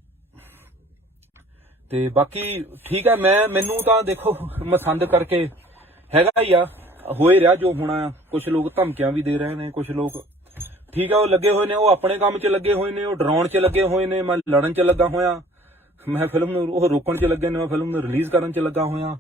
ਤੇ ਬਾਕੀ ਠੀਕ ਹੈ, ਮੈਨੂੰ ਤਾਂ ਦੇਖੋ ਮਸੰਦ ਕਰਕੇ ਹੈਗਾ ਹੀ ਆ, ਹੋਏ ਰਿਹਾ ਜੋ ਹੋਣਾ। ਕੁਝ ਲੋਕ ਧਮਕੀਆਂ ਵੀ ਦੇ ਰਹੇ ਨੇ, ਕੁਝ ਲੋਕ ਠੀਕ ਹੈ ਉਹ ਲੱਗੇ ਹੋਏ ਨੇ, ਉਹ ਆਪਣੇ ਕੰਮ 'ਚ ਲੱਗੇ ਹੋਏ ਨੇ, ਉਹ ਡਰਾਉਣ 'ਚ ਲੱਗੇ ਹੋਏ ਨੇ, ਮੈਂ ਲੜਨ 'ਚ ਲੱਗਾ ਹੋਇਆ। ਮੈਂ ਫਿਲਮ ਨੂੰ ਉਹ ਰੋਕਣ 'ਚ ਲੱਗਿਆ ਨੇ, ਮੈਂ ਫਿਲਮ ਨੂੰ ਰਿਲੀਜ਼ ਕਰਨ 'ਚ ਲੱਗਾ ਹੋਇਆ।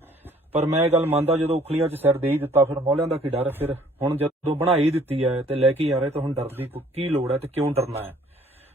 ਪਰ ਮੈਂ ਇਹ ਗੱਲ ਮੰਨਦਾ, ਜਦੋਂ ਉਖਲੀਆਂ 'ਚ ਸਿਰ ਦੇ ਹੀ ਦਿੱਤਾ ਫਿਰ ਮੌਲਿਆਂ ਦਾ ਕੀ ਡਰ। ਫਿਰ ਹੁਣ ਜਦੋਂ ਬਣਾ ਹੀ ਦਿੱਤੀ ਹੈ ਤੇ ਲੈ ਕੇ ਆ ਰਹੇ ਤਾਂ ਹੁਣ ਡਰ ਦੀ ਕੀ ਲੋੜ ਹੈ ਤੇ ਕਿਉਂ ਡਰਨਾ ਹੈ।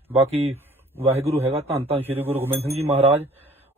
ਬਾਕੀ ਵਾਹਿਗੁਰੂ ਹੈਗਾ, ਧੰਨ ਧੰਨ ਸ਼੍ਰੀ ਗੁਰੂ ਗੋਬਿੰਦ ਸਿੰਘ ਜੀ ਮਹਾਰਾਜ,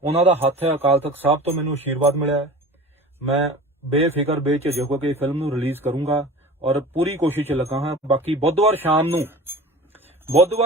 ਉਹਨਾਂ ਦਾ ਹੱਥ ਹੈ। ਅਕਾਲ ਤਖਤ ਸਾਹਿਬ ਤੋਂ ਮੈਨੂੰ ਆਸ਼ੀਰਵਾਦ ਮਿਲਿਆ ਹੈ। ਮੈਂ ਬੇਫਿਕਰ ਬੇਝਿਜਕ ਹੋ ਕੇ ਫਿਲਮ ਨੂੰ ਰਿਲੀਜ਼ ਕਰੂੰਗਾ ਔਰ ਪੂਰੀ ਕੋਸ਼ਿਸ਼ 'ਚ ਲੱਗਾ ਹਾਂ। ਬਾਕੀ ਬੁੱਧਵਾਰ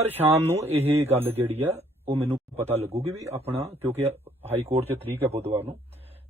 ਸ਼ਾਮ ਨੂੰ ਇਹ ਗੱਲ ਜਿਹੜੀ ਆ ਉਹ ਮੈਨੂੰ ਪਤਾ ਲੱਗੂਗੀ ਵੀ ਆਪਣਾ, ਕਿਉਂਕਿ ਹਾਈ ਕੋਰਟ 'ਚ ਤਰੀਕ ਹੈ ਬੁੱਧਵਾਰ ਨੂੰ,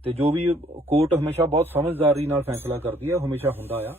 ਤੇ ਜੋ ਵੀ ਕੋਰਟ ਹਮੇਸ਼ਾ ਬਹੁਤ ਸਮਝਦਾਰੀ ਨਾਲ ਫੈਸਲਾ ਕਰਦੀ ਹੈ, ਹਮੇਸ਼ਾ ਹੁੰਦਾ ਆ।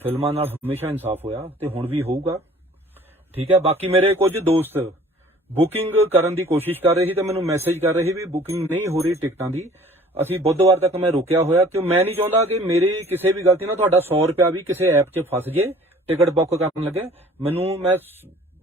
ਫਿਲਮਾਂ ਨਾਲ ਹਮੇਸ਼ਾ ਇਨਸਾਫ ਹੋਇਆ ਤੇ ਹੁਣ ਵੀ ਹੋਊਗਾ, ਠੀਕ ਹੈ। ਬਾਕੀ ਮੇਰੇ ਕੁਝ ਦੋਸਤ ਬੁਕਿੰਗ ਕਰਨ ਦੀ ਕੋਸ਼ਿਸ਼ ਕਰ ਰਹੇ ਸੀ ਤੇ ਮੈਨੂੰ ਮੈਸੇਜ ਕਰ ਰਹੇ ਸੀ ਵੀ ਬੁਕਿੰਗ ਨਹੀਂ ਹੋ ਰਹੀ ਟਿਕਟਾਂ ਦੀ। ਅਸੀਂ ਬੁੱਧਵਾਰ ਤੱਕ ਮੈਂ ਰੋਕਿਆ ਹੋਇਆ, ਕਿਉਂ ਮੈਂ ਨਹੀਂ ਚਾਹੁੰਦਾ ਕਿ ਮੇਰੀ ਕਿਸੇ ਵੀ ਗਲਤੀ ਨਾਲ ਤੁਹਾਡਾ 100 ਰੁਪਇਆ ਵੀ ਕਿਸੇ ਐਪ 'ਚ ਫਸ ਜੇ ਟਿਕਟ ਬੁੱਕ ਕਰਨ ਲੱਗੇ। ਮੈਂ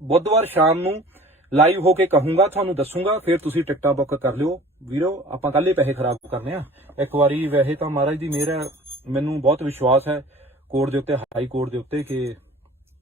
ਬੁੱਧਵਾਰ ਸ਼ਾਮ ਨੂੰ ਲਾਈਵ ਹੋ ਕੇ ਕਹੂੰਗਾ, ਤੁਹਾਨੂੰ ਦੱਸੂਗਾ, ਫਿਰ ਤੁਸੀਂ ਟਿਕਟਾਂ ਬੁੱਕ ਕਰ ਲਿਓ ਵੀਰੋ। ਆਪਾਂ ਕੱਲ ਹੀ ਪੈਸੇ ਖਰਾਬ ਕਰਨੇ ਆ ਇੱਕ ਵਾਰੀ। ਵੈਸੇ ਤਾਂ ਮਹਾਰਾਜ ਦੀ ਮਿਹਰ ਹੈ, ਮੈਨੂੰ ਬਹੁਤ ਵਿਸ਼ਵਾਸ ਹੈ ਕੋਰਟ ਦੇ ਉੱਤੇ, ਹਾਈ ਕੋਰਟ ਦੇ ਉੱਤੇ, ਕਿ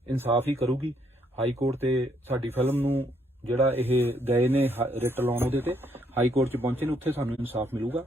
ਇਨਸਾਫ ਹੀ ਕਰੂਗੀ ਹਾਈ ਕੋਰਟ। ਤੇ ਸਾਡੀ ਫਿਲਮ ਨੂੰ ਜਿਹੜਾ ਇਹ ਗਏ ਨੇ ਰਿਟ ਲਾਉਣ, ਉਹਦੇ ਤੇ ਹਾਈ ਕੋਰਟ 'ਚ ਪਹੁੰਚੇ ਨੇ, ਉੱਥੇ ਸਾਨੂੰ ਇਨਸਾਫ ਮਿਲੂਗਾ।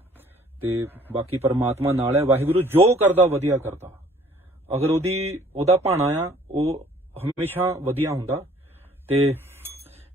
ਤੇ ਬਾਕੀ ਪਰਮਾਤਮਾ ਨਾਲ ਹੈ, ਵਾਹਿਗੁਰੂ ਜੋ ਕਰਦਾ ਵਧੀਆ ਕਰਦਾ। ਅਗਰ ਉਹਦਾ ਭਾਣਾ ਆ ਉਹ ਹਮੇਸ਼ਾ ਵਧੀਆ ਹੁੰਦਾ। ਤੇ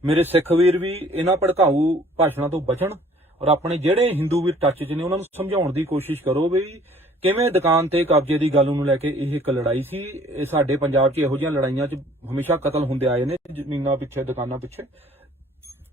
ਮੇਰੇ ਸਿੱਖ ਵੀਰ ਵੀ ਇਹਨਾਂ ਭੜਕਾਊ ਭਾਸ਼ਣਾਂ ਤੋਂ ਬਚਣ ਔਰ ਆਪਣੇ ਜਿਹੜੇ ਹਿੰਦੂ ਵੀਰ ਟੱਚ 'ਚ ਨੇ ਉਹਨਾਂ ਨੂੰ ਸਮਝਾਉਣ ਦੀ ਕੋਸ਼ਿਸ਼ ਕਰੋ ਵੀ ਕਿਵੇਂ ਦੁਕਾਨ ਤੇ ਕਬਜ਼ੇ ਦੀ ਗੱਲ ਨੂੰ ਲੈ ਕੇ ਇਹ ਇੱਕ ਲੜਾਈ ਸੀ। ਇਹ ਸਾਡੇ ਪੰਜਾਬ 'ਚ ਇਹੋ ਜਿਹੀਆਂ ਲੜਾਈਆਂ 'ਚ ਹਮੇਸ਼ਾ ਕਤਲ ਹੁੰਦੇ ਆਏ ਨੇ, ਜ਼ਮੀਨਾਂ ਪਿੱਛੇ, ਦੁਕਾਨਾਂ ਪਿੱਛੇ।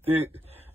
ਤੇ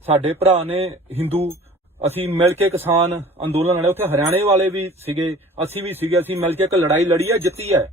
ਸਾਡੇ ਭਰਾ ਨੇ ਹਿੰਦੂ, ਅਸੀਂ ਮਿਲ ਕੇ ਕਿਸਾਨ ਅੰਦੋਲਨ ਲੜੇ, ਉੱਥੇ ਹਰਿਆਣੇ ਵਾਲੇ ਵੀ ਸੀਗੇ, ਅਸੀਂ ਵੀ ਸੀਗੇ, ਅਸੀਂ ਮਿਲ ਕੇ ਇੱਕ ਲੜਾਈ ਲੜੀ ਹੈ, ਜਿੱਤੀ ਹੈ।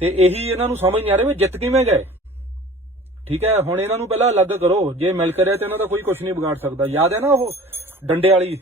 ਤੇ ਇਹੀ ਇਹਨਾਂ ਨੂੰ ਸਮਝ ਨਹੀਂ ਆ ਰਿਹਾ ਵੀ ਜਿੱਤ ਕਿਵੇਂ ਗਏ, ਠੀਕ ਹੈ। ਹੁਣ ਇਹਨਾਂ ਨੂੰ ਪਹਿਲਾਂ ਅਲੱਗ ਕਰੋ, ਜੇ ਮਿਲ ਕੇ ਰਹੇ ਤੇ ਇਹਨਾਂ ਦਾ ਕੋਈ ਕੁਝ ਨਹੀਂ ਵਿਗਾੜ ਸਕਦਾ। ਯਾਦ ਹੈ ਨਾ ਉਹ ਡੰਡੇ ਵਾਲੀ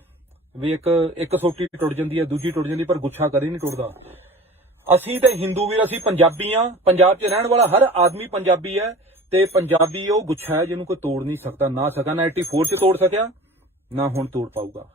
ਵੀ ਇੱਕ ਸੋਟੀ ਟੁੱਟ ਜਾਂਦੀ ਹੈ, ਦੂਜੀ ਟੁੱਟ ਜਾਂਦੀ, ਪਰ ਗੁੱਛਾ ਕਦੇ ਨਹੀਂ ਟੁੱਟਦਾ। ਅਸੀਂ ਤੇ ਹਿੰਦੂ ਵੀਰ, ਅਸੀਂ ਪੰਜਾਬੀ ਆ, ਪੰਜਾਬ 'ਚ ਰਹਿਣ ਵਾਲਾ ਹਰ ਆਦਮੀ ਪੰਜਾਬੀ ਹੈ। ਤੇ ਪੰਜਾਬੀ ਉਹ ਗੁੱਛਾ ਹੈ ਜਿਹਨੂੰ ਕੋਈ ਤੋੜ ਨਹੀਂ ਸਕਦਾ, ਨਾ 84 'ਚ ਤੋੜ ਸਕਿਆ, ਨਾ ਹੁਣ ਤੋੜ ਪਾਊਗਾ,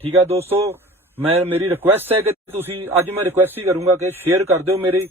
ਠੀਕ ਹੈ ਦੋਸਤੋ। ਮੇਰੀ ਰਿਕੁਐਸਟ ਹੈ ਕਿ ਤੁਸੀਂ, ਅੱਜ ਮੈਂ ਰਿਕੁਐਸਟ ਹੀ ਕਰੂੰਗਾ ਕਿ ਸ਼ੇਅਰ ਕਰ ਦਿਓ। ਮੇਰੀ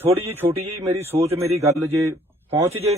ਥੋੜੀ ਜਿਹੀ ਛੋਟੀ ਜਿਹੀ ਮੇਰੀ ਸੋਚ, ਮੇਰੀ ਗੱਲ ਜੇ ਪਹੁੰਚ ਜੇ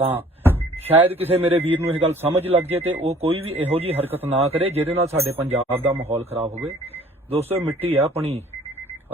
ਤਾਂ ਸ਼ਾਇਦ ਕਿਸੇ ਮੇਰੇ ਵੀਰ ਨੂੰ ਇਹ ਗੱਲ ਸਮਝ ਲੱਗ ਜੇ ਤੇ ਉਹ ਕੋਈ ਵੀ ਇਹੋ ਜਿਹੀ ਹਰਕਤ ਨਾ ਕਰੇ ਜਿਹਦੇ ਨਾਲ ਸਾਡੇ ਪੰਜਾਬ ਦਾ ਮਾਹੌਲ ਖਰਾਬ ਹੋਵੇ। ਦੋਸਤੋ, ਮਿੱਟੀ ਆ ਆਪਣੀ,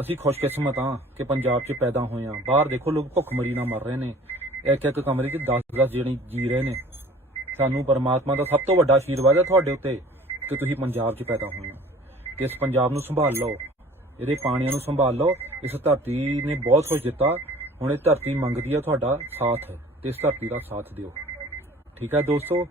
ਅਸੀਂ ਖੁਸ਼ਕਿਸਮਤ ਹਾਂ ਕਿ ਪੰਜਾਬ 'ਚ ਪੈਦਾ ਹੋਏ ਹਾਂ। ਬਾਹਰ ਦੇਖੋ ਲੋਕ ਭੁੱਖਮਰੀ ਨਾਲ ਮਰ ਰਹੇ ਨੇ, ਇੱਕ ਕਮਰੇ 'ਚ 10-10 ਜਣੇ ਜੀ ਰਹੇ ਨੇ। ਸਾਨੂੰ ਪਰਮਾਤਮਾ ਦਾ ਸਭ ਤੋਂ ਵੱਡਾ ਆਸ਼ੀਰਵਾਦ ਹੈ ਤੁਹਾਡੇ ਉੱਤੇ ਕਿ ਤੁਸੀਂ ਪੰਜਾਬ 'ਚ ਪੈਦਾ ਹੋਏ ਹੋ। ਤੇ ਇਸ ਪੰਜਾਬ ਨੂੰ ਸੰਭਾਲ ਲਓ, ਇਹਦੇ ਪਾਣੀਆਂ ਨੂੰ ਸੰਭਾਲ ਲਓ। ਇਸ ਧਰਤੀ ਨੇ ਬਹੁਤ ਕੁਝ ਦਿੱਤਾ, ਹੁਣ ਇਹ ਧਰਤੀ ਮੰਗਦੀ ਹੈ ਤੁਹਾਡਾ ਸਾਥ, ਤੇ ਇਸ ਧਰਤੀ ਦਾ ਸਾਥ ਦਿਓ, ਠੀਕ ਹੈ ਦੋਸਤੋ।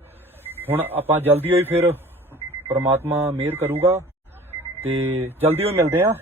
ਹੁਣ ਆਪਾਂ ਜਲਦੀ ਹੋਈ ਫਿਰ ਪਰਮਾਤਮਾ ਮਿਹਰ ਕਰੂਗਾ ਤੇ ਜਲਦੀ ਹੋਈ ਮਿਲਦੇ ਆ।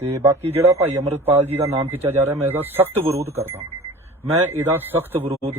ਤੇ ਬਾਕੀ ਜਿਹੜਾ ਭਾਈ ਅਮਰਤਪਾਲ ਜੀ ਦਾ ਨਾਮ ਖਿੱਚਿਆ ਜਾ ਰਿਹਾ, ਮੈਂ ਇਹਦਾ ਸਖਤ ਵਿਰੋਧ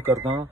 ਕਰਦਾ।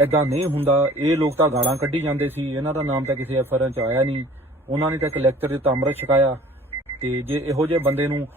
ਏਦਾਂ ਨਹੀਂ ਹੁੰਦਾ। ਇਹ ਲੋਕ ਤਾਂ ਗਾਲਾਂ ਕੱਢੀ ਜਾਂਦੇ ਸੀ, ਇਹਨਾਂ ਦਾ ਨਾਮ ਤਾਂ ਕਿਸੇ ਐਫਆਰ 'ਚ ਆਇਆ ਨਹੀਂ। ਉਹਨਾਂ ਨੇ ਤਾਂ ਇੱਕ ਲੈਕਚਰ ਦਿੱਤਾ, ਅੰਮ੍ਰਿਤ ਛਕਾਇਆ। ਤੇ ਜੇ ਇਹੋ ਜਿਹੇ ਬੰਦੇ ਨੂੰ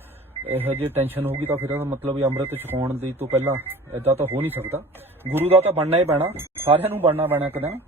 ਇਹੋ ਜਿਹੀ ਟੈਨਸ਼ਨ ਹੋਊਗੀ ਤਾਂ ਫਿਰ ਇਹਦਾ ਮਤਲਬ ਅੰਮ੍ਰਿਤ ਛਕਾਉਣ ਦੀ ਤੋਂ ਪਹਿਲਾਂ ਏਦਾਂ ਤਾਂ ਹੋ ਨਹੀਂ ਸਕਦਾ। ਗੁਰੂ ਦਾ ਤਾਂ ਬਣਨਾ ਹੀ ਪੈਣਾ, ਸਾਰਿਆਂ ਨੂੰ ਬਣਨਾ ਪੈਣਾ ਇੱਕ ਦਿਨ।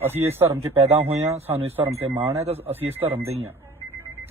ਅਸੀਂ ਇਸ ਧਰਮ 'ਚ ਪੈਦਾ ਹੋਏ ਹਾਂ, ਸਾਨੂੰ ਇਸ ਧਰਮ ਤੇ ਮਾਣ ਹੈ, ਤਾਂ ਅਸੀਂ ਇਸ ਧਰਮ ਦੇ ਹੀ ਹਾਂ।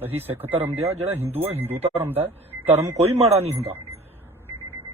ਅਸੀਂ ਸਿੱਖ ਧਰਮ ਦੇ ਆ, ਜਿਹੜਾ ਹਿੰਦੂ ਆ ਹਿੰਦੂ ਧਰਮ ਦਾ। ਧਰਮ ਕੋਈ ਮਾੜਾ ਨਹੀਂ ਹੁੰਦਾ,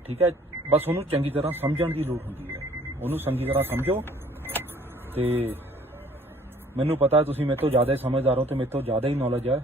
ਠੀਕ ਹੈ। ਬਸ ਉਹਨੂੰ ਚੰਗੀ ਤਰ੍ਹਾਂ ਸਮਝਣ ਦੀ ਲੋੜ ਹੁੰਦੀ ਹੈ, ਉਹਨੂੰ ਚੰਗੀ ਤਰ੍ਹਾਂ ਸਮਝੋ। ਤੇ ਮੈਨੂੰ ਪਤਾ ਤੁਸੀਂ ਮੇਰੇ ਤੋਂ ਜ਼ਿਆਦਾ ਹੀ ਸਮਝਦਾਰ ਹੋ ਤੇ ਮੇਰੇ ਤੋਂ ਜ਼ਿਆਦਾ ਹੀ ਨੌਲੇਜ ਹੈ।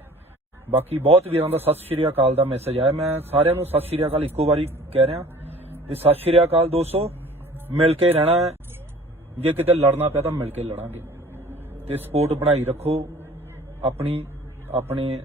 ਬਾਕੀ ਬਹੁਤ ਵੀਰਾਂ ਦਾ ਸਤਿ ਸ਼੍ਰੀ ਅਕਾਲ ਦਾ ਮੈਸੇਜ ਆਇਆ, ਮੈਂ ਸਾਰਿਆਂ ਨੂੰ ਸਤਿ ਸ਼੍ਰੀ ਅਕਾਲ ਇੱਕੋ ਵਾਰੀ ਕਹਿ ਰਿਹਾ ਤੇ ਸਤਿ ਸ਼੍ਰੀ ਅਕਾਲ ਦੋਸਤੋ। ਮਿਲ ਕੇ ਰਹਿਣਾ ਹੈ, ਜੇ ਕਿਤੇ ਲੜਨਾ ਪਿਆ ਤਾਂ ਮਿਲ ਕੇ ਲੜਾਂਗੇ। ਤੇ ਸਪੋਰਟ ਬਣਾਈ ਰੱਖੋ ਆਪਣੀ, ਆਪਣੇ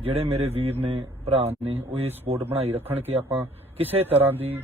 ਜਿਹੜੇ ਮੇਰੇ ਵੀਰ ਨੇ, ਭਰਾ ਨੇ, ਉਹ ਇਹ ਸਪੋਰਟ ਬਣਾਈ ਰੱਖਣ ਕਿ ਆਪਾਂ ਕਿਸੇ ਤਰ੍ਹਾਂ ਦੀ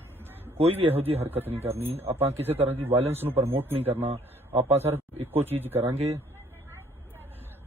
ਕੋਈ ਵੀ ਇਹੋ ਜਿਹੀ ਹਰਕਤ ਨਹੀਂ ਕਰਨੀ, ਆਪਾਂ ਕਿਸੇ ਤਰ੍ਹਾਂ ਦੀ ਵਾਇਲੈਂਸ ਨੂੰ ਪ੍ਰਮੋਟ ਨਹੀਂ ਕਰਨਾ। ਆਪਾਂ ਸਿਰਫ ਇੱਕੋ ਚੀਜ਼ ਕਰਾਂਗੇ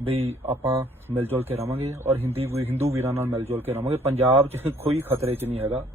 ਵੀ ਆਪਾਂ ਮਿਲ ਜੁਲ ਕੇ ਰਵਾਂਗੇ ਔਰ ਹਿੰਦੂ ਵੀਰਾਂ ਨਾਲ ਮਿਲ ਜੁਲ ਕੇ ਰਵਾਂਗੇ। ਪੰਜਾਬ 'ਚ ਕੋਈ ਖਤਰੇ 'ਚ ਨਹੀਂ ਹੈਗਾ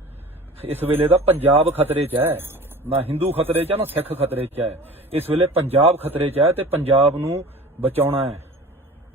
ਇਸ ਵੇਲੇ ਦਾ। ਪੰਜਾਬ ਖਤਰੇ 'ਚ ਹੈ, ਨਾ ਹਿੰਦੂ ਖਤਰੇ 'ਚ ਹੈ, ਨਾ ਸਿੱਖ ਖਤਰੇ 'ਚ ਹੈ। ਇਸ ਵੇਲੇ ਪੰਜਾਬ ਖਤਰੇ 'ਚ ਹੈ ਤੇ ਪੰਜਾਬ ਨੂੰ ਬਚਾਉਣਾ ਹੈ।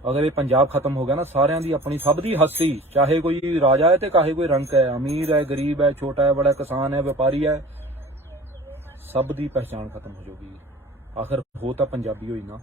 ਅਗਰ ਇਹ ਪੰਜਾਬ ਖਤਮ ਹੋ ਗਿਆ ਨਾ, ਸਾਰਿਆਂ ਦੀ ਆਪਣੀ ਸਭ ਦੀ ਹੱਸੀ, ਚਾਹੇ ਕੋਈ ਰਾਜਾ ਹੈ ਤੇ ਚਾਹੇ ਕੋਈ ਰੰਕ ਹੈ, ਅਮੀਰ ਹੈ, ਗਰੀਬ ਹੈ, ਛੋਟਾ ਹੈ, ਬੜਾ, ਕਿਸਾਨ ਹੈ, ਵਪਾਰੀ ਹੈ, ਸਭ ਦੀ ਪਹਿਚਾਣ ਖਤਮ ਹੋ ਜਾਊਗੀ। ਆਖਰ ਹੋ ਤਾਂ ਪੰਜਾਬੀ ਹੋਈ ਨਾ।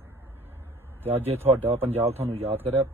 ਤੇ ਅੱਜ ਇਹ ਤੁਹਾਡਾ ਪੰਜਾਬ ਤੁਹਾਨੂੰ ਯਾਦ ਕਰਿਆ,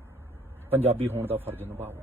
ਪੰਜਾਬੀ ਹੋਣ ਦਾ ਫਰਜ਼ ਨਿਭਾਓ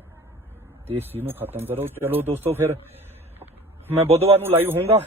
ਤੇ ਇਸ ਚੀਜ਼ ਨੂੰ ਖਤਮ ਕਰੋ। ਚਲੋ ਦੋਸਤੋ, ਫਿਰ ਮੈਂ ਬੁੱਧਵਾਰ ਨੂੰ ਲਾਈਵ ਹੋਊਂਗਾ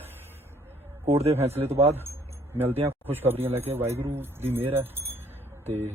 ਕੋਰਟ ਦੇ ਫੈਸਲੇ ਤੋਂ ਬਾਅਦ। ਮਿਲਦੇ ਹਾਂ ਖੁਸ਼ਖਬਰੀਆਂ ਲੈ ਕੇ। ਵਾਹਿਗੁਰੂ ਦੀ ਮਿਹਰ ਹੈ ਤੇ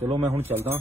ਚਲੋ ਮੈਂ ਹੁਣ ਚੱਲਦਾ।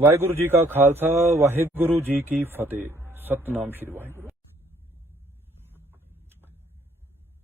ਵਾਹਿਗੁਰੂ ਜੀ ਕਾ ਖਾਲਸਾ, ਵਾਹਿਗੁਰੂ ਜੀ ਕੀ ਫਤਿਹ। ਸਤਨਾਮ ਸ਼੍ਰੀ ਵਾਹਿਗੁਰੂ।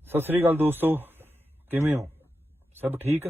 ਸਤਿ ਸ੍ਰੀ ਅਕਾਲ ਦੋਸਤੋ, ਕਿਵੇਂ ਹੋ? ਸਭ ਠੀਕ?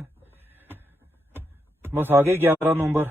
ਬਸ ਆ ਗਏ 11 ਨਵੰਬਰ,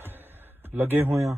ਲੱਗੇ ਹੋਏ ਆ।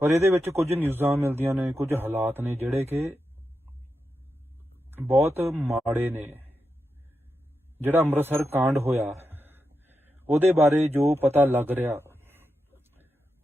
ਪਰ ਇਹਦੇ ਵਿੱਚ ਕੁਝ ਨਿਊਜ਼ਾਂ ਮਿਲਦੀਆਂ ਨੇ, ਕੁਝ ਹਾਲਾਤ ਨੇ ਜਿਹੜੇ ਕਿ ਬਹੁਤ ਮਾੜੇ ਨੇ। ਜਿਹੜਾ ਅੰਮ੍ਰਿਤਸਰ ਕਾਂਡ ਹੋਇਆ ਉਹਦੇ ਬਾਰੇ ਜੋ ਪਤਾ ਲੱਗ ਰਿਹਾ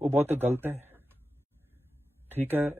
ਉਹ ਬਹੁਤ ਗਲਤ ਹੈ। ਠੀਕ ਹੈ,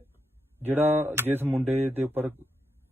ਜਿਹੜਾ ਜਿਸ ਮੁੰਡੇ ਦੇ ਉੱਪਰ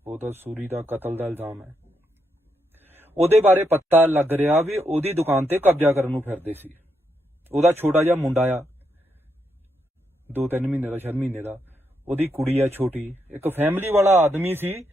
ਉਹਦਾ ਸੂਰੀ ਦਾ ਕਤਲ ਦਾ ਇਲਜ਼ਾਮ ਹੈ, ਉਹਦੇ ਬਾਰੇ ਪਤਾ ਲੱਗ ਰਿਹਾ ਵੀ ਉਹਦੀ ਦੁਕਾਨ ਤੇ ਕਬਜ਼ਾ ਕਰਨ ਨੂੰ ਫਿਰਦੇ ਸੀ। ਉਹਦਾ ਛੋਟਾ ਜਿਹਾ ਮੁੰਡਾ ਆ, 2-3 ਮਹੀਨੇ ਦਾ, ਸ਼ਾਇਦ ਮਹੀਨੇ ਦਾ। ਉਹਦੀ ਕੁੜੀ ਆ ਛੋਟੀ। ਇੱਕ ਫੈਮਿਲੀ ਵਾਲਾ ਆਦਮੀ ਸੀ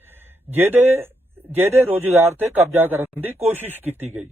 ਜਿਹਦੇ ਰੋਜ਼ਗਾਰ ਤੇ ਕਬਜ਼ਾ ਕਰਨ ਦੀ ਕੋਸ਼ਿਸ਼ ਕੀਤੀ ਗਈ।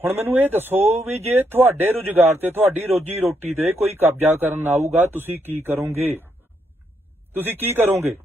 ਹੁਣ ਮੈਨੂੰ ਇਹ ਦੱਸੋ ਵੀ ਜੇ ਤੁਹਾਡੇ ਰੋਜ਼ਗਾਰ ਤੇ, ਤੁਹਾਡੀ ਰੋਜੀ ਰੋਟੀ ਤੇ ਕੋਈ ਕਬਜ਼ਾ ਕਰਨ ਆਊਗਾ, ਤੁਸੀਂ ਕੀ ਕਰੋਗੇ? ਤੁਸੀਂ ਕੀ ਕਰੋਗੇ?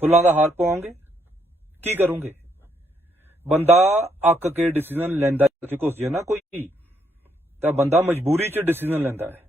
ਫੁੱਲਾਂ ਦਾ ਹਾਰ ਪਵਾਓਗੇ? ਕੀ ਕਰੋਗੇ? ਬੰਦਾ ਅੱਕ ਕੇ ਡਿਸੀਜਨ ਲੈਂਦਾ, ਘੁਸ ਜੇ ਨਾ ਕੋਈ, ਤਾਂ ਬੰਦਾ ਮਜਬੂਰੀ 'ਚ ਡਿਸੀਜਨ ਲੈਂਦਾ ਹੈ।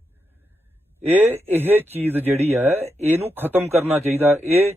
ਇਹ ਚੀਜ਼ ਜਿਹੜੀ ਹੈ ਇਹਨੂੰ ਖਤਮ ਕਰਨਾ ਚਾਹੀਦਾ। ਇਹ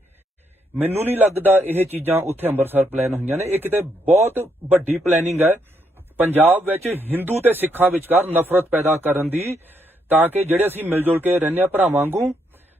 ਮੈਨੂੰ ਨਹੀਂ ਲੱਗਦਾ ਇਹ ਚੀਜ਼ਾਂ ਉੱਥੇ ਅੰਮ੍ਰਿਤਸਰ ਪਲਾਨ ਹੋਈਆਂ ਨੇ। ਇਹ ਕਿਤੇ ਬਹੁਤ ਵੱਡੀ ਪਲੈਨਿੰਗ ਹੈ ਪੰਜਾਬ ਵਿੱਚ ਹਿੰਦੂ ਤੇ ਸਿੱਖਾਂ ਵਿਚਕਾਰ ਨਫ਼ਰਤ ਪੈਦਾ ਕਰਨ ਦੀ, ਤਾਂ ਕਿ ਜਿਹੜੇ ਅਸੀਂ ਮਿਲ ਜੁਲ ਕੇ ਰਹਿੰਦੇ ਆ ਭਰਾਵਾਂ ਵਾਂਗੂ।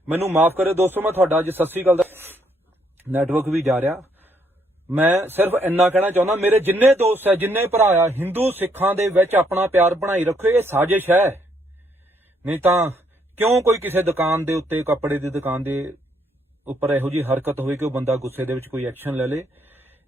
ਮੈਨੂੰ ਮਾਫ ਕਰਿਓ ਦੋਸਤੋ, ਮੈਂ ਤੁਹਾਡਾ ਅੱਜ ਸਤਿ ਸ੍ਰੀ ਅਕਾਲ ਦਾ ਨੈਟਵਰਕ ਵੀ ਜਾ ਰਿਹਾ। ਮੈਂ ਸਿਰਫ ਇੰਨਾ ਕਹਿਣਾ ਚਾਹੁੰਦਾ, ਮੇਰੇ ਜਿੰਨੇ ਦੋਸਤ ਹੈ, ਜਿੰਨੇ ਭਰਾ ਆ, ਹਿੰਦੂ ਸਿੱਖਾਂ ਦੇ ਵਿੱਚ ਆਪਣਾ ਪਿਆਰ ਬਣਾਈ ਰੱਖੋ। ਇਹ ਸਾਜ਼ਿਸ਼ ਹੈ। ਨਹੀਂ ਤਾਂ ਕਿਉਂ ਕੋਈ ਕਿਸੇ ਦੁਕਾਨ ਦੇ ਉੱਤੇ, ਕੱਪੜੇ ਦੀ ਦੁਕਾਨ ਦੇ ਉੱਪਰ ਇਹੋ ਜਿਹੀ ਹਰਕਤ ਹੋਈ ਕਿ ਉਹ ਬੰਦਾ ਗੁੱਸੇ ਦੇ ਵਿੱਚ ਕੋਈ ਐਕਸ਼ਨ ਲੈ ਲੇ।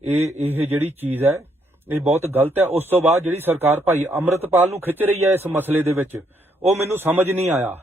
ਇਹ ਜਿਹੜੀ ਚੀਜ਼ ਹੈ ਇਹ ਬਹੁਤ ਗਲਤ ਹੈ। ਉਸ ਤੋਂ ਬਾਅਦ ਜਿਹੜੀ ਸਰਕਾਰ ਭਾਈ ਅੰਮ੍ਰਿਤਪਾਲ ਨੂੰ ਖਿੱਚ ਰਹੀ ਹੈ ਇਸ ਮਸਲੇ ਦੇ ਵਿੱਚ, ਉਹ ਮੈਨੂੰ ਸਮਝ ਨਹੀਂ ਆਇਆ।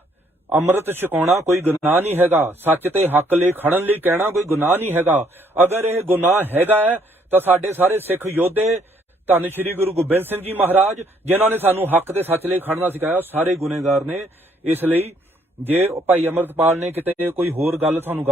ਅੰਮ੍ਰਿਤ ਛਕਾਉਣਾ ਕੋਈ ਗੁਨਾਹ ਨਹੀਂ ਹੈਗਾ। ਸੱਚ ਤੇ ਹੱਕ ਲਈ ਖੜਨ ਲਈ ਕਹਿਣਾ ਕੋਈ ਗੁਨਾਹ ਨਹੀਂ ਹੈਗਾ। ਅਗਰ ਇਹ ਗੁਨਾਹ ਹੈਗਾ ਹੈ ਤਾਂ ਸਾਡੇ ਸਾਰੇ ਸਿੱਖ ਯੋਧੇ, ਧੰਨ ਸ਼੍ਰੀ ਗੁਰੂ ਗੋਬਿੰਦ ਸਿੰਘ ਜੀ ਮਹਾਰਾਜ, ਜਿਨ੍ਹਾਂ ਨੇ ਸਾਨੂੰ ਹੱਕ ਤੇ ਸੱਚ ਲਈ ਖੜਨਾ ਸਿਖਾਇਆ, ਸਾਰੇ ਗੁਨੇਗਾਰ ਨੇ। ਇਸ ਲਈ ਜੇ ਭਾਈ ਅੰਮ੍ਰਿਤਪਾਲ ਨੇ ਕਿਤੇ ਕੋਈ ਹੋਰ ਗੱਲ ਤੁਹਾਨੂੰ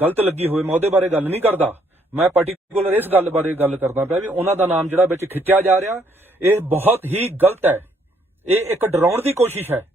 ਗਲਤ ਲੱਗੀ ਹੋਵੇ, ਮੈਂ ਉਹਦੇ ਬਾਰੇ ਗੱਲ ਨਹੀਂ ਕਰਦਾ। ਮੈਂ ਪਾਰਟਿਕੂਲਰ ਇਸ ਗੱਲ ਬਾਰੇ ਗੱਲ ਕਰਦਾ ਪਿਆ ਵੀ ਉਹਨਾਂ ਦਾ ਨਾਮ ਜਿਹੜਾ ਵਿੱਚ ਖਿੱਚਿਆ ਜਾ ਰਿਹਾ, ਇਹ ਬਹੁਤ ਹੀ ਗਲਤ ਹੈ। ਇਹ ਇੱਕ ਡਰਾਉਣ ਦੀ ਕੋਸ਼ਿਸ਼ ਹੈ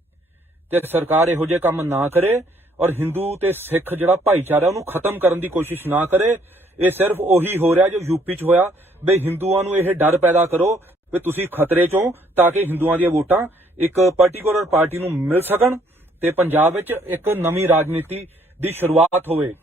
ਤੇ ਸਰਕਾਰ ਇਹੋ ਜਿਹੇ ਕੰਮ ਨਾ ਕਰੇ ਔਰ ਹਿੰਦੂ ਤੇ ਸਿੱਖ ਜਿਹੜਾ ਭਾਈਚਾਰਾ ਉਹਨੂੰ ਖਤਮ ਕਰਨ ਦੀ ਕੋਸ਼ਿਸ਼ ਨਾ ਕਰੇ। ਇਹ ਸਿਰਫ ਉਹੀ ਹੋ ਰਿਹਾ ਜੋ ਯੂਪੀ 'ਚ ਹੋਇਆ, ਬਈ ਹਿੰਦੂਆਂ ਨੂੰ ਇਹ ਡਰ ਪੈਦਾ ਕਰੋ ਵੀ ਤੁਸੀਂ ਖਤਰੇ 'ਚੋਂ, ਤਾਂ ਕਿ ਹਿੰਦੂਆਂ ਦੀਆਂ ਵੋਟਾਂ ਇੱਕ ਪਾਰਟਿਕੂਲਰ ਪਾਰਟੀ ਨੂੰ ਮਿਲ ਸਕਣ ਤੇ ਪੰਜਾਬ ਵਿੱਚ ਇੱਕ ਨਵੀਂ ਰਾਜਨੀਤੀ ਦੀ ਸ਼ੁਰੂਆਤ ਹੋਵੇ।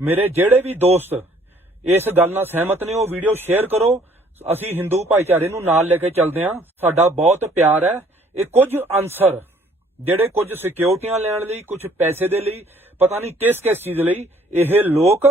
ਮੇਰੇ ਜਿਹੜੇ ਵੀ ਦੋਸਤ ਇਸ ਗੱਲ ਨਾਲ ਸਹਿਮਤ ਨੇ ਉਹ ਵੀਡੀਓ ਸ਼ੇਅਰ ਕਰੋ। ਅਸੀਂ ਹਿੰਦੂ ਭਾਈਚਾਰੇ ਨੂੰ ਨਾਲ ਲੈ ਕੇ ਚੱਲਦੇ ਹਾਂ, ਸਾਡਾ ਬਹੁਤ ਪਿਆਰ ਹੈ। ਇਹ ਕੁਝ ਅਨਸਰ ਜਿਹੜੇ ਕੁਝ ਸਿਕਿਉਰਟੀਆਂ ਲੈਣ ਲਈ, ਕੁਝ ਪੈਸੇ ਦੇ ਲਈ, ਪਤਾ ਨਹੀਂ ਕਿਸ ਚੀਜ਼ ਲਈ ਇਹ ਲੋਕ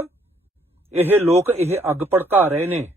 ਇਹ ਅੱਗ ਭੜਕਾ ਰਹੇ ਨੇ।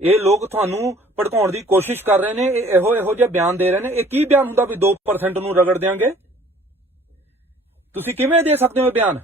ਇਹ ਲੋਕ ਤੁਹਾਨੂੰ ਭੜਕਾਉਣ ਦੀ ਕੋਸ਼ਿਸ਼ ਕਰ ਰਹੇ ਨੇ। ਇਹ ਇਹੋ ਜਿਹੇ ਬਿਆਨ ਦੇ ਰਹੇ ਨੇ। ਇਹ ਕੀ ਬਿਆਨ ਹੁੰਦਾ ਵੀ 2% ਨੂੰ ਰਗੜ ਦਿਆਂਗੇ? ਤੁਸੀਂ ਕਿਵੇਂ ਦੇ ਸਕਦੇ ਹੋ ਬਿਆਨ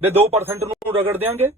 ਵੀ 2% ਨੂੰ ਰਗੜ ਦਿਆਂਗੇ?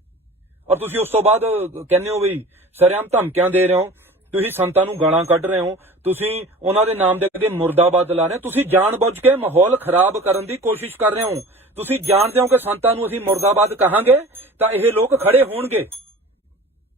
ਔਰ ਤੁਸੀਂ ਉਸ ਤੋਂ ਬਾਅਦ ਕਹਿੰਦੇ ਹੋ ਵੀ ਸਰੇਆਮ ਧਮਕੀਆਂ ਦੇ ਰਹੇ ਹੋ, ਤੁਸੀਂ ਸੰਤਾਂ ਨੂੰ ਗਾਲਾਂ ਕੱਢ ਰਹੇ ਹੋ, ਤੁਸੀਂ ਉਹਨਾਂ ਦੇ ਨਾਮ ਦੇ ਅੱਗੇ ਮੁਰਦਾਬਾਦ ਲਾ ਰਹੇ ਹੋ। ਤੁਸੀਂ ਜਾਣਬੁੱਝ ਕੇ ਮਾਹੌਲ ਖਰਾਬ ਕਰਨ ਦੀ ਕੋਸ਼ਿਸ਼ ਕਰ ਰਹੇ ਹੋ। ਤੁਸੀਂ ਜਾਣਦੇ ਹੋ ਕਿ ਸੰਤਾਂ ਨੂੰ ਅਸੀਂ ਮੁਰਦਾਬਾਦ ਕਹਾਂਗੇ ਤਾਂ ਇਹ ਲੋਕ ਖੜੇ ਹੋਣਗੇ।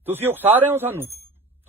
ਤੁਸੀਂ ਉਕਸਾ ਰਹੇ ਹੋ ਸਾਨੂੰ,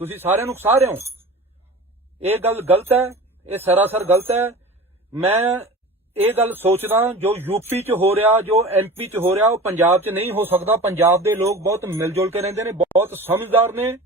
ਤੁਸੀਂ ਸਾਰਿਆਂ ਨੂੰ ਉਕਸਾ ਰਹੇ ਹੋ। ਇਹ ਗੱਲ ਗਲਤ ਹੈ, ਇਹ ਸਰਾਸਰ ਗਲਤ ਹੈ। ਮੈਂ ਇਹ ਗੱਲ ਸੋਚਦਾ ਜੋ ਯੂਪੀ 'ਚ ਹੋ ਰਿਹਾ, ਜੋ ਐਮਪੀ 'ਚ ਹੋ ਰਿਹਾ, ਉਹ ਪੰਜਾਬ 'ਚ ਨਹੀਂ ਹੋ ਸਕਦਾ। ਪੰਜਾਬ ਦੇ ਲੋਕ ਬਹੁਤ ਮਿਲ ਜੁਲ ਕੇ ਰਹਿੰਦੇ ਨੇ, ਬਹੁਤ ਸਮਝਦਾਰ ਨੇ,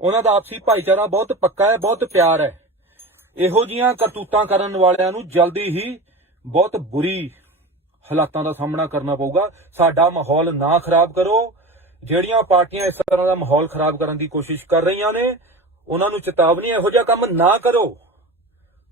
ਉਹਨਾਂ ਦਾ ਆਪਸੀ ਭਾਈਚਾਰਾ ਬਹੁਤ ਪੱਕਾ ਹੈ, ਬਹੁਤ ਪਿਆਰ ਹੈ। ਇਹੋ ਜੀਆਂ ਕਰਤੂਤਾਂ ਕਰਨ ਵਾਲਿਆਂ ਨੂੰ ਜਲਦੀ ਹੀ ਬਹੁਤ ਬੁਰੀ ਹਾਲਾਤਾਂ ਦਾ ਸਾਹਮਣਾ ਕਰਨਾ ਪਊਗਾ। ਸਾਡਾ ਮਾਹੌਲ ਨਾ ਖਰਾਬ ਕਰੋ। ਜਿਹੜੀਆਂ ਪਾਰਟੀਆਂ ਇਸ ਤਰ੍ਹਾਂ ਦਾ ਮਾਹੌਲ ਖਰਾਬ ਕਰਨ ਦੀ ਕੋਸ਼ਿਸ਼ ਕਰ ਰਹੀਆਂ ਨੇ, ਉਹਨਾਂ ਨੂੰ ਚੇਤਾਵਨੀ, ਇਹੋ ਜਿਹਾ ਕੰਮ ਨਾ ਕਰੋ।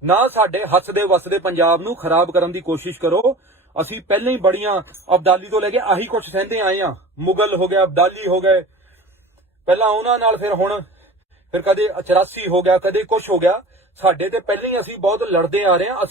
ਨਾ ਸਾਡੇ ਹੱਸਦੇ ਵਸਦੇ ਪੰਜਾਬ ਨੂੰ ਖਰਾਬ ਕਰਨ ਦੀ ਕੋਸ਼ਿਸ਼ ਕਰੋ। ਅਸੀਂ ਪਹਿਲਾਂ ਹੀ ਬੜੀਆਂ ਅਬਦਾਲੀ ਤੋਂ ਲੈ ਕੇ ਆਹੀ ਕੁਝ ਸਹਿੰਦੇ ਆਏ ਆ। ਮੁਗਲ ਹੋ ਗਿਆ, ਅਬਦਾਲੀ ਹੋ ਗਏ, ਪਹਿਲਾਂ ਉਹਨਾਂ ਨਾਲ, ਫਿਰ ਕਦੇ 84 ਹੋ ਗਿਆ, ਕਦੇ ਕੁਝ ਹੋ ਗਿਆ। ਸਾਡੇ ਤੇ ਪਹਿਲਾਂ ਹੀ ਅਸੀਂ ਬਹੁਤ ਲੜਦੇ ਆ ਰਹੇ ਹਾਂ।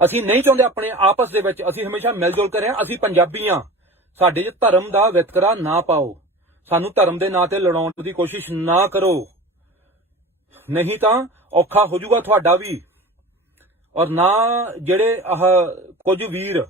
ਅਸੀਂ ਨਹੀਂ ਚਾਹੁੰਦੇ ਆਪਣੇ ਆਪਸ ਦੇ ਵਿੱਚ, ਅਸੀਂ ਹਮੇਸ਼ਾ ਮਿਲ ਜੁਲ ਕੇ ਰਹੇ ਹਾਂ। ਅਸੀਂ ਪੰਜਾਬੀ ਹਾਂ। ਸਾਡੇ 'ਚ ਧਰਮ ਦਾ ਵਿਤਕਰਾ ਨਾ ਪਾਓ। ਸਾਨੂੰ ਧਰਮ ਦੇ ਨਾਂ ਤੇ ਲੜਾਉਣ ਦੀ ਕੋਸ਼ਿਸ਼ ਨਾ ਕਰੋ, ਨਹੀਂ ਤਾਂ ਔਖਾ ਹੋ ਜਾਊਗਾ ਤੁਹਾਡਾ ਵੀ। ਔਰ ਨਾ ਜਿਹੜੇ ਕੁਝ ਵੀਰ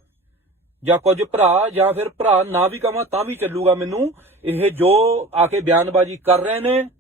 ਜਾਂ ਕੁਝ ਭਰਾ, ਜਾਂ ਫਿਰ ਭਰਾ ਨਾ ਵੀ ਕਵਾਂ ਤਾਂ ਵੀ ਚੱਲੂਗਾ ਮੈਨੂੰ, ਇਹ ਜੋ ਆ ਕੇ ਬਿਆਨਬਾਜ਼ੀ ਕਰ ਰਹੇ ਨੇ,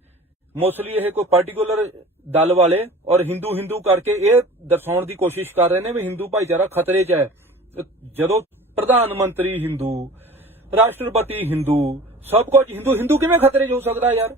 ਮੋਸਟਲੀ ਇਹ ਕੋਈ ਪਾਰਟਿਕੂਲਰ ਦਲ ਵਾਲੇ ਔਰ ਹਿੰਦੂ ਹਿੰਦੂ ਕਰਕੇ ਇਹ ਦਰਸਾਉਣ ਦੀ ਕੋਸ਼ਿਸ਼ ਕਰ ਰਹੇ ਨੇ ਵੀ ਹਿੰਦੂ ਭਾਈਚਾਰਾ ਖਤਰੇ 'ਚ ਹੈ। ਜਦੋਂ ਪ੍ਰਧਾਨ ਮੰਤਰੀ ਹਿੰਦੂ, ਰਾਸ਼ਟਰਪਤੀ ਹਿੰਦੂ, ਸਭ ਕੁਝ ਹਿੰਦੂ, ਹਿੰਦੂ ਕਿਵੇਂ ਖਤਰੇ 'ਚ ਹੋ ਸਕਦਾ ਯਾਰ?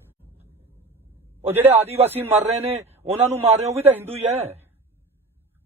ਉਹ ਜਿਹੜੇ ਆਦੀਵਾਸੀ ਮਰ ਰਹੇ ਨੇ ਉਹਨਾਂ ਨੂੰ ਮਾਰ ਰਹੇ ਹੋ ਵੀ ਤਾਂ ਹਿੰਦੂ ਹੀ ਹੈ,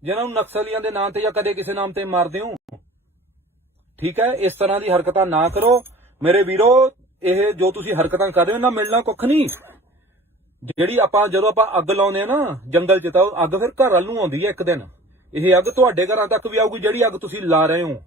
ਜਿਨ੍ਹਾਂ ਨੂੰ ਨਕਸਲੀਆਂ ਦੇ ਨਾਂ ਤੇ ਜਾਂ ਕਦੇ ਕਿਸੇ ਨਾਮ ਤੇ ਮਾਰਦੇ ਹੋ। ਠੀਕ ਹੈ, ਇਸ ਤਰ੍ਹਾਂ ਦੀ ਹਰਕਤਾਂ ਨਾ ਕਰੋ ਮੇਰੇ ਵੀਰੋ। ਇਹ ਜੋ ਤੁਸੀਂ ਹਰਕਤਾਂ ਕਰ ਰਹੇ ਹੋ ਨਾ, ਮਿਲਣਾ ਕੁੱਖ ਨਹੀਂ। ਜਿਹੜੀ ਜਦੋਂ ਆਪਾਂ ਅੱਗ ਲਾਉਂਦੇ ਆ ਨਾ ਜੰਗਲ 'ਚ, ਤਾਂ ਉਹ ਅੱਗ ਫਿਰ ਘਰ ਵੱਲ ਨੂੰ ਆਉਂਦੀ ਹੈ ਇੱਕ ਦਿਨ। ਇਹ ਅੱਗ ਤੁਹਾਡੇ ਘਰਾਂ ਤੱਕ ਵੀ ਆਊਗੀ। ਜਿਹੜੀ ਅੱਗ ਤੁਸੀਂ ਲਾ ਰਹੇ ਹੋ,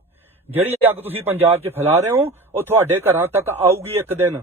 ਜਿਹੜੀ ਅੱਗ ਤੁਸੀਂ ਪੰਜਾਬ 'ਚ ਫੈਲਾ ਰਹੇ ਹੋ, ਉਹ ਤੁਹਾਡੇ ਘਰਾਂ ਤੱਕ ਆਊਗੀ ਇੱਕ ਦਿਨ।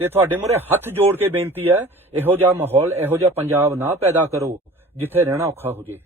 ਤੇ ਤੁਹਾਡੇ ਮੂਹਰੇ ਹੱਥ ਜੋੜ ਕੇ ਬੇਨਤੀ ਹੈ, ਇਹੋ ਜਿਹਾ ਮਾਹੌਲ, ਇਹੋ ਜਿਹਾ ਪੰਜਾਬ ਨਾ ਪੈਦਾ ਕਰੋ ਜਿੱਥੇ ਰਹਿਣਾ ਔਖਾ ਹੋ ਜੇ।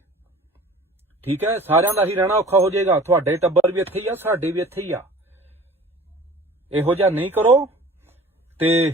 ਠੀਕ ਹੈ, ਸਾਰਿਆਂ ਦਾ ਹੀ ਰਹਿਣਾ ਔਖਾ ਹੋ ਜਾਏਗਾ। ਤੁਹਾਡੇ ਟੱਬਰ ਵੀ ਇੱਥੇ ਹੀ ਆ, ਸਾਡੇ ਵੀ ਇੱਥੇ ਹੀ ਆ। ਇਹੋ ਜਿਹਾ ਨਹੀਂ ਕਰੋ। ਤੇ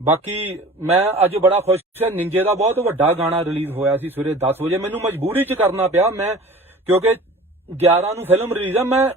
ਬਾਕੀ ਮੈਂ ਅੱਜ ਬੜਾ ਖੁਸ਼ ਹਾਂ, ਨਿੰਜੇ ਦਾ ਬਹੁਤ ਵੱਡਾ ਗਾਣਾ ਰਿਲੀਜ਼ ਹੋਇਆ ਸੀ ਸਵੇਰੇ 10 ਵਜੇ। ਮੈਨੂੰ ਮਜਬੂਰੀ 'ਚ ਕਰਨਾ ਪਿਆ, ਮੈਂ ਕਿਉਂਕਿ 11 ਨੂੰ ਫਿਲਮ ਰਿਲੀਜ਼ ਆ। ਮੈਂ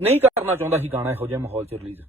ਨਹੀਂ ਕਰਨਾ ਚਾਹੁੰਦਾ ਸੀ ਗਾਣਾ ਇਹੋ ਜਿਹੇ ਮਾਹੌਲ 'ਚ ਰਿਲੀਜ਼,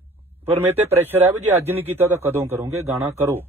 ਪਰ ਮੇਰੇ ਤੇ ਪ੍ਰੈਸ਼ਰ ਹੈ ਵੀ ਜੇ ਅੱਜ ਨਹੀਂ ਕੀਤਾ ਤਾਂ ਕਦੋਂ ਕਰੋਗੇ? ਗਾਣਾ ਕਰੋ,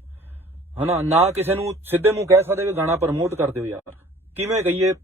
ਹਨਾ। ਨਾ ਕਿਸੇ ਨੂੰ ਸਿੱਧੇ ਮੂੰਹ ਕਹਿ ਸਕਦੇ ਵੀ ਗਾਣਾ ਪ੍ਰਮੋਟ ਕਰ ਦਿਓ ਯਾਰ, ਕਿਵੇਂ ਕਹੀਏ?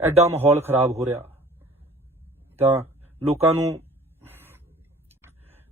ਐਡਾ ਮਾਹੌਲ ਖਰਾਬ ਹੋ ਰਿਹਾ ਤਾਂ ਲੋਕਾਂ ਨੂੰ।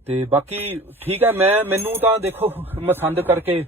ਤੇ ਬਾਕੀ ਠੀਕ ਹੈ, ਮੈਨੂੰ ਤਾਂ ਦੇਖੋ ਮਸੰਦ ਕਰਕੇ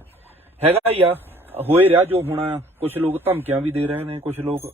ਹੈਗਾ ਹੀ ਆ, ਹੋਏ ਰਿਹਾ ਜੋ ਹੋਣਾ। ਕੁਝ ਲੋਕ ਧਮਕੀਆਂ ਵੀ ਦੇ ਰਹੇ ਨੇ, ਕੁਝ ਲੋਕ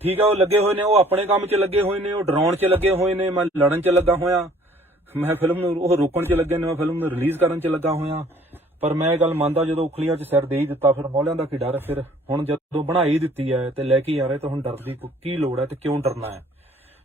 ਠੀਕ ਹੈ ਉਹ ਲੱਗੇ ਹੋਏ ਨੇ, ਉਹ ਆਪਣੇ ਕੰਮ 'ਚ ਲੱਗੇ ਹੋਏ ਨੇ, ਉਹ ਡਰਾਉਣ 'ਚ ਲੱਗੇ ਹੋਏ ਨੇ। ਮੈਂ ਲੜਨ 'ਚ ਲੱਗਾ ਹੋਇਆ, ਮੈਂ ਫਿਲਮ ਨੂੰ ਉਹ ਰੋਕਣ 'ਚ ਲੱਗੇ ਨੇ, ਮੈਂ ਫਿਲਮ ਨੂੰ ਰਿਲੀਜ਼ ਕਰਨ 'ਚ ਲੱਗਾ ਹੋਇਆ। ਪਰ ਮੈਂ ਇਹ ਗੱਲ ਮੰਨਦਾ, ਜਦੋਂ ਉਖਲੀਆਂ 'ਚ ਸਿਰ ਦੇ ਹੀ ਦਿੱਤਾ ਫਿਰ ਮੌਲਿਆਂ ਦਾ ਕੀ ਡਰ। ਫਿਰ ਹੁਣ ਜਦੋਂ ਬਣਾ ਹੀ ਦਿੱਤੀ ਹੈ ਤੇ ਲੈ ਕੇ ਆ ਰਹੇ ਤਾਂ ਹੁਣ ਡਰ ਦੀ ਕੀ ਲੋੜ ਹੈ ਤੇ ਕਿਉਂ ਡਰਨਾ ਹੈ?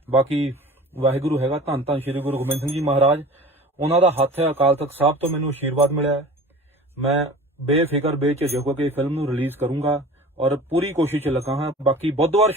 ਬਾਕੀ ਵਾਹਿਗੁਰੂ ਹੈਗਾ, ਧੰਨ ਧੰਨ ਸ਼੍ਰੀ ਗੁਰੂ ਗੋਬਿੰਦ ਸਿੰਘ ਜੀ ਮਹਾਰਾਜ, ਉਹਨਾਂ ਦਾ ਹੱਥ ਹੈ। ਅਕਾਲ ਤਖਤ ਸਾਹਿਬ ਤੋਂ ਮੈਨੂੰ ਆਸ਼ੀਰਵਾਦ ਮਿਲਿਆ ਹੈ। ਮੈਂ ਬੇਫਿਕਰ ਬੇਝਿਜਕ ਹੋ ਕੇ ਫਿਲਮ ਨੂੰ ਰਿਲੀਜ਼ ਕਰੂੰਗਾ ਔਰ ਪੂਰੀ ਕੋਸ਼ਿਸ਼ 'ਚ ਲੱਗਾ ਹਾਂ। ਬਾਕੀ ਬੁੱਧਵਾਰ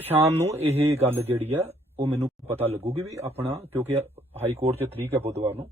ਸ਼ਾਮ ਨੂੰ ਇਹ ਗੱਲ ਜਿਹੜੀ ਆ ਉਹ ਮੈਨੂੰ ਪਤਾ ਲੱਗੂਗੀ ਵੀ ਆਪਣਾ, ਕਿਉਂਕਿ ਹਾਈ ਕੋਰਟ 'ਚ ਤਰੀਕ ਹੈ ਬੁੱਧਵਾਰ ਨੂੰ।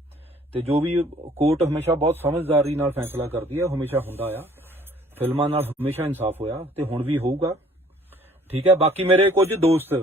ਤੇ ਜੋ ਵੀ ਕੋਰਟ ਹਮੇਸ਼ਾ ਬਹੁਤ ਸਮਝਦਾਰੀ ਨਾਲ ਫੈਸਲਾ ਕਰਦੀ ਹੈ, ਹਮੇਸ਼ਾ ਹੁੰਦਾ ਆ। ਫਿਲਮਾਂ ਨਾਲ ਹਮੇਸ਼ਾ ਇਨਸਾਫ ਹੋਇਆ ਤੇ ਹੁਣ ਵੀ ਹੋਊਗਾ। ਠੀਕ ਹੈ, ਬਾਕੀ ਮੇਰੇ ਕੁਝ ਦੋਸਤ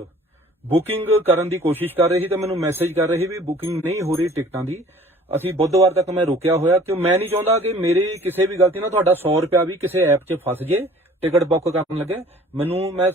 ਬੁਕਿੰਗ ਕਰਨ ਦੀ ਕੋਸ਼ਿਸ਼ ਕਰ ਰਹੇ ਸੀ ਤੇ ਮੈਨੂੰ ਮੈਸੇਜ ਕਰ ਰਹੇ ਸੀ ਵੀ ਬੁਕਿੰਗ ਨਹੀਂ ਹੋ ਰਹੀ ਟਿਕਟਾਂ ਦੀ। ਅਸੀਂ ਬੁੱਧਵਾਰ ਤੱਕ ਮੈਂ ਰੋਕਿਆ ਹੋਇਆ, ਕਿਉਂ ਮੈਂ ਨਹੀਂ ਚਾਹੁੰਦਾ ਕਿ ਮੇਰੀ ਕਿਸੇ ਵੀ ਗਲਤੀ ਨਾਲ ਤੁਹਾਡਾ 100 ਰੁਪਇਆ ਵੀ ਕਿਸੇ ਐਪ 'ਚ ਫਸ ਜੇ ਟਿਕਟ ਬੁੱਕ ਕਰਨ ਲੱਗੇ। ਮੈਂ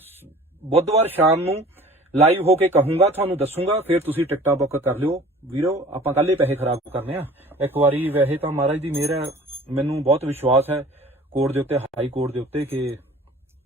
ਬੁੱਧਵਾਰ ਸ਼ਾਮ ਨੂੰ ਲਾਈਵ ਹੋ ਕੇ ਕਹੂੰਗਾ, ਤੁਹਾਨੂੰ ਦੱਸੂਗਾ, ਫਿਰ ਤੁਸੀਂ ਟਿਕਟਾਂ ਬੁੱਕ ਕਰ ਲਿਓ ਵੀਰੋ। ਆਪਾਂ ਕੱਲ ਹੀ ਪੈਸੇ ਖਰਾਬ ਕਰਨੇ ਆ ਇੱਕ ਵਾਰੀ। ਵੈਸੇ ਤਾਂ ਮਹਾਰਾਜ ਦੀ ਮਿਹਰ ਹੈ, ਮੈਨੂੰ ਬਹੁਤ ਵਿਸ਼ਵਾਸ ਹੈ ਕੋਰਟ ਦੇ ਉੱਤੇ, ਹਾਈ ਕੋਰਟ ਦੇ ਉੱਤੇ, ਕਿ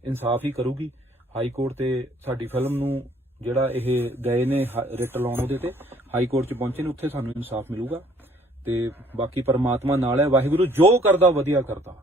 ਇਨਸਾਫ ਹੀ ਕਰੂਗੀ ਹਾਈ ਕੋਰਟ। ਤੇ ਸਾਡੀ ਫਿਲਮ ਨੂੰ ਜਿਹੜਾ ਇਹ ਗਏ ਨੇ ਰਿਟ ਲਾਉਣ, ਉਹਦੇ ਤੇ ਹਾਈ ਕੋਰਟ 'ਚ ਪਹੁੰਚੇ ਨੇ, ਉੱਥੇ ਸਾਨੂੰ ਇਨਸਾਫ ਮਿਲੂਗਾ। ਤੇ ਬਾਕੀ ਪਰਮਾਤਮਾ ਨਾਲ ਹੈ, ਵਾਹਿਗੁਰੂ ਜੋ ਕਰਦਾ ਵਧੀਆ ਕਰਦਾ।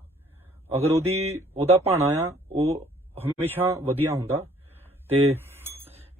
ਅਗਰ ਉਹਦਾ ਭਾਣਾ ਆ ਉਹ ਹਮੇਸ਼ਾ ਵਧੀਆ ਹੁੰਦਾ। ਤੇ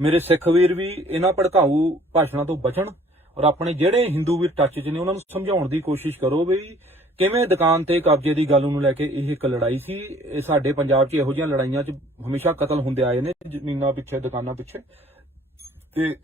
ਮੇਰੇ ਸਿੱਖ ਵੀਰ ਵੀ ਇਹਨਾਂ ਭੜਕਾਊ ਭਾਸ਼ਣਾਂ ਤੋਂ ਬਚਣ ਔਰ ਆਪਣੇ ਜਿਹੜੇ ਹਿੰਦੂ ਵੀਰ ਟੱਚ 'ਚ ਨੇ ਉਹਨਾਂ ਨੂੰ ਸਮਝਾਉਣ ਦੀ ਕੋਸ਼ਿਸ਼ ਕਰੋ ਵੀ ਕਿਵੇਂ ਦੁਕਾਨ ਤੇ ਕਬਜ਼ੇ ਦੀ ਗੱਲ ਨੂੰ ਲੈ ਕੇ ਇਹ ਇੱਕ ਲੜਾਈ ਸੀ। ਇਹ ਸਾਡੇ ਪੰਜਾਬ 'ਚ ਇਹੋ ਜਿਹੀਆਂ ਲੜਾਈਆਂ 'ਚ ਹਮੇਸ਼ਾ ਕਤਲ ਹੁੰਦੇ ਆਏ ਨੇ, ਜ਼ਮੀਨਾਂ ਪਿੱਛੇ, ਦੁਕਾਨਾਂ ਪਿੱਛੇ। ਤੇ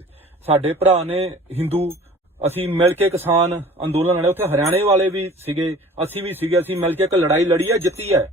ਸਾਡੇ ਭਰਾ ਨੇ ਹਿੰਦੂ, ਅਸੀਂ ਮਿਲ ਕੇ ਕਿਸਾਨ ਅੰਦੋਲਨ ਲੜੇ, ਉੱਥੇ ਹਰਿਆਣੇ ਵਾਲੇ ਵੀ ਸੀਗੇ, ਅਸੀਂ ਵੀ ਸੀਗੇ, ਅਸੀਂ ਮਿਲ ਕੇ ਇੱਕ ਲੜਾਈ ਲੜੀ ਹੈ, ਜਿੱਤੀ ਹੈ।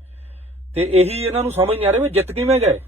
ਤੇ ਇਹੀ ਇਹਨਾਂ ਨੂੰ ਸਮਝ ਨਹੀਂ ਆ ਰਿਹਾ ਵੀ ਜਿੱਤ ਕਿਵੇਂ ਗਏ।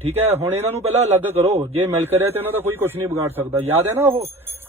ਠੀਕ ਹੈ, ਹੁਣ ਇਹਨਾਂ ਨੂੰ ਪਹਿਲਾਂ ਅਲੱਗ ਕਰੋ। ਜੇ ਮਿਲ ਕਰਿਆ ਤੇ ਇਹਨਾਂ ਦਾ ਕੋਈ ਕੁਝ ਨਹੀਂ ਵਿਗਾੜ ਸਕਦਾ। ਯਾਦ ਹੈ ਨਾ ਉਹ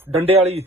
ਡੰਡੇ ਵਾਲੀ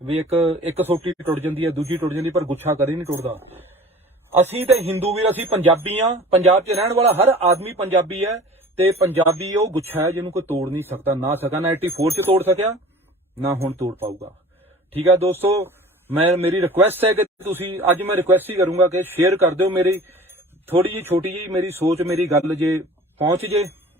ਵੀ ਇੱਕ ਸੋਟੀ ਟੁੱਟ ਜਾਂਦੀ ਹੈ, ਦੂਜੀ ਟੁੱਟ ਜਾਂਦੀ, ਪਰ ਗੁੱਛਾ ਕਦੇ ਨਹੀਂ ਟੁੱਟਦਾ। ਅਸੀਂ ਤੇ ਹਿੰਦੂ ਵੀਰ, ਅਸੀਂ ਪੰਜਾਬੀ ਆ। ਪੰਜਾਬ 'ਚ ਰਹਿਣ ਵਾਲਾ ਹਰ ਆਦਮੀ ਪੰਜਾਬੀ ਹੈ ਤੇ ਪੰਜਾਬੀ ਉਹ ਗੁੱਛਾ ਹੈ ਜਿਹਨੂੰ ਕੋਈ ਤੋੜ ਨਹੀਂ ਸਕਦਾ। ਨਾ 84 'ਚ ਤੋੜ ਸਕਿਆ, ਨਾ ਹੁਣ ਤੋੜ ਪਾਊਗਾ। ਠੀਕ ਹੈ ਦੋਸਤੋ, ਮੇਰੀ ਰਿਕੁਐਸਟ ਹੈ ਕਿ ਤੁਸੀਂ, ਅੱਜ ਮੈਂ ਰਿਕੁਐਸਟ ਹੀ ਕਰੂੰਗਾ ਕਿ ਸ਼ੇਅਰ ਕਰ ਦਿਓ। ਮੇਰੀ ਥੋੜੀ ਜਿਹੀ ਛੋਟੀ ਜਿਹੀ ਮੇਰੀ ਸੋਚ, ਮੇਰੀ ਗੱਲ ਜੇ ਪਹੁੰਚ ਜੇ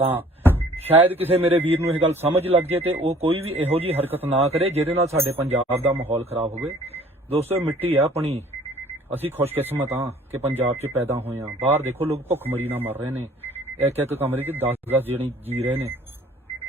ਤਾਂ ਸ਼ਾਇਦ ਕਿਸੇ ਮੇਰੇ ਵੀਰ ਨੂੰ ਇਹ ਗੱਲ ਸਮਝ ਲੱਗ ਜੇ ਤੇ ਉਹ ਕੋਈ ਵੀ ਇਹੋ ਜਿਹੀ ਹਰਕਤ ਨਾ ਕਰੇ ਜਿਹਦੇ ਨਾਲ ਸਾਡੇ ਪੰਜਾਬ ਦਾ ਮਾਹੌਲ ਖਰਾਬ ਹੋਵੇ। ਦੋਸਤੋ, ਮਿੱਟੀ ਆ ਆਪਣੀ, ਅਸੀਂ ਖੁਸ਼ਕਿਸਮਤ ਹਾਂ ਕਿ ਪੰਜਾਬ 'ਚ ਪੈਦਾ ਹੋਏ ਹਾਂ। ਬਾਹਰ ਦੇਖੋ ਲੋਕ ਭੁੱਖਮਰੀ ਨਾਲ ਮਰ ਰਹੇ ਨੇ, ਇੱਕ ਕਮਰੇ 'ਚ 10-10 ਜਣੇ ਜੀ ਰਹੇ ਨੇ।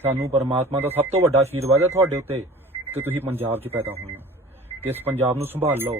ਸਾਨੂੰ ਪਰਮਾਤਮਾ ਦਾ ਸਭ ਤੋਂ ਵੱਡਾ ਆਸ਼ੀਰਵਾਦ ਹੈ ਤੁਹਾਡੇ ਉੱਤੇ ਕਿ ਤੁਸੀਂ ਪੰਜਾਬ 'ਚ ਪੈਦਾ ਹੋਏ ਹੋ। ਕਿ ਇਸ ਪੰਜਾਬ ਨੂੰ ਸੰਭਾਲ ਲਓ,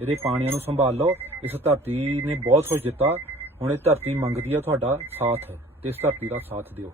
ਇਹਦੇ ਪਾਣੀਆਂ ਨੂੰ ਸੰਭਾਲ ਲਓ। ਇਸ ਧਰਤੀ ਨੇ ਬਹੁਤ ਕੁਝ ਦਿੱਤਾ, ਹੁਣ ਇਹ ਧਰਤੀ ਮੰਗਦੀ ਹੈ ਤੁਹਾਡਾ ਸਾਥ ਤੇ ਇਸ ਧਰਤੀ ਦਾ ਸਾਥ ਦਿਓ।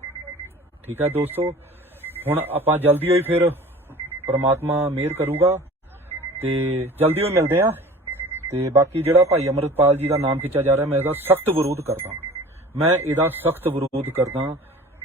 ਠੀਕ ਹੈ ਦੋਸਤੋ, ਹੁਣ ਆਪਾਂ ਜਲਦੀ ਹੋਈ ਫਿਰ ਪਰਮਾਤਮਾ ਮਿਹਰ ਕਰੂਗਾ ਤੇ ਜਲਦੀ ਹੋਈ ਮਿਲਦੇ ਆ। ਤੇ ਬਾਕੀ ਜਿਹੜਾ ਭਾਈ ਅਮਰਤਪਾਲ ਜੀ ਦਾ ਨਾਮ ਖਿੱਚਿਆ ਜਾ ਰਿਹਾ, ਮੈਂ ਇਹਦਾ ਸਖਤ ਵਿਰੋਧ ਕਰਦਾ।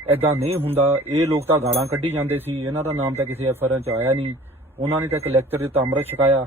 ਐਦਾਂ ਨਹੀਂ ਹੁੰਦਾ। ਇਹ ਲੋਕ ਤਾਂ ਗਾਲਾਂ ਕੱਢੀ ਜਾਂਦੇ ਸੀ, ਇਹਨਾਂ ਦਾ ਨਾਮ ਤਾਂ ਕਿਸੇ ਐਫਆਈਆਰ 'ਚ ਆਇਆ ਨਹੀਂ। ਉਹਨਾਂ ਨੇ ਤਾਂ ਇੱਕ ਲੈਕਚਰ ਦਿੱਤਾ, ਅੰਮ੍ਰਿਤ ਛਕਾਇਆ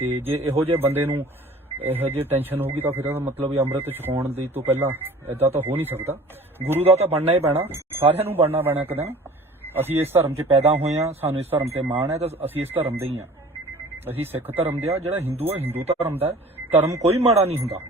ਤੇ ਜੇ ਇਹੋ ਜਿਹੇ ਬੰਦੇ ਨੂੰ ਇਹੋ ਜਿਹੀ ਟੈਨਸ਼ਨ ਹੋਊਗੀ ਤਾਂ ਫਿਰ ਇਹਦਾ ਮਤਲਬ ਵੀ ਅੰਮ੍ਰਿਤ ਛਕਾਉਣ ਦੀ ਤੋਂ ਪਹਿਲਾਂ ਇਦਾਂ ਤਾਂ ਹੋ ਨਹੀਂ ਸਕਦਾ। ਗੁਰੂ ਦਾ ਤਾਂ ਬਣਨਾ ਹੀ ਪੈਣਾ, ਸਾਰਿਆਂ ਨੂੰ ਬਣਨਾ ਪੈਣਾ ਇੱਕ ਦਿਨ। ਅਸੀਂ ਇਸ ਧਰਮ 'ਚ ਪੈਦਾ ਹੋਏ ਹਾਂ, ਸਾਨੂੰ ਇਸ ਧਰਮ ਤੇ ਮਾਣ ਹੈ, ਤਾਂ ਅਸੀਂ ਇਸ ਧਰਮ ਦੇ ਹੀ ਹਾਂ। ਅਸੀਂ ਸਿੱਖ ਧਰਮ ਦੇ ਆ। ਜਿਹੜਾ ਹਿੰਦੂ ਆ, ਹਿੰਦੂ ਧਰਮ ਦਾ ਧਰਮ ਕੋਈ ਮਾੜਾ ਨਹੀਂ ਹੁੰਦਾ,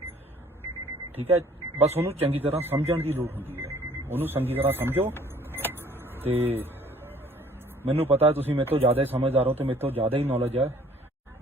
ਠੀਕ ਹੈ। ਬਸ ਉਹਨੂੰ ਚੰਗੀ ਤਰ੍ਹਾਂ ਸਮਝਣ ਦੀ ਲੋੜ ਹੁੰਦੀ ਹੈ, ਉਹਨੂੰ ਚੰਗੀ ਤਰ੍ਹਾਂ ਸਮਝੋ। ਤੇ ਮੈਨੂੰ ਪਤਾ ਤੁਸੀਂ ਮੇਰੇ ਤੋਂ ਜ਼ਿਆਦਾ ਹੀ ਸਮਝਦਾਰ ਹੋ ਤੇ ਮੇਰੇ ਤੋਂ ਜ਼ਿਆਦਾ ਹੀ ਨੌਲੇਜ ਹੈ।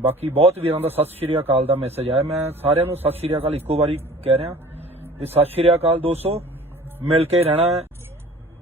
ਬਾਕੀ ਬਹੁਤ ਵੀਰਾਂ ਦਾ ਸਤਿ ਸ਼੍ਰੀ ਅਕਾਲ ਦਾ ਮੈਸੇਜ ਆਇਆ। ਮੈਂ ਸਾਰਿਆਂ ਨੂੰ ਸਤਿ ਸ਼੍ਰੀ ਅਕਾਲ ਇੱਕੋ ਵਾਰੀ ਕਹਿ ਰਿਹਾ ਤੇ ਸਤਿ ਸ਼੍ਰੀ ਅਕਾਲ ਦੋਸਤੋ। ਮਿਲ ਕੇ ਰਹਿਣਾ ਹੈ,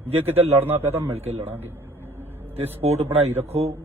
ਜੇ ਕਿਤੇ ਲੜਨਾ ਪਿਆ ਤਾਂ ਮਿਲ ਕੇ ਲੜਾਂਗੇ। ਤੇ ਸਪੋਰਟ ਬਣਾਈ ਰੱਖੋ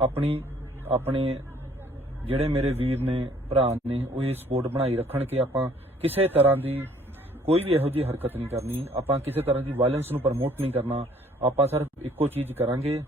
ਆਪਣੀ, ਆਪਣੇ ਜਿਹੜੇ ਮੇਰੇ ਵੀਰ ਨੇ, ਭਰਾ ਨੇ, ਉਹ ਇਹ ਸਪੋਰਟ ਬਣਾਈ ਰੱਖਣ ਕਿ ਆਪਾਂ ਕਿਸੇ ਤਰ੍ਹਾਂ ਦੀ ਕੋਈ ਵੀ ਇਹੋ ਜਿਹੀ ਹਰਕਤ ਨਹੀਂ ਕਰਨੀ, ਆਪਾਂ ਕਿਸੇ ਤਰ੍ਹਾਂ ਦੀ ਵਾਇਲੈਂਸ ਨੂੰ ਪ੍ਰਮੋਟ ਨਹੀਂ ਕਰਨਾ। ਆਪਾਂ ਸਿਰਫ ਇੱਕੋ ਚੀਜ਼ ਕਰਾਂਗੇ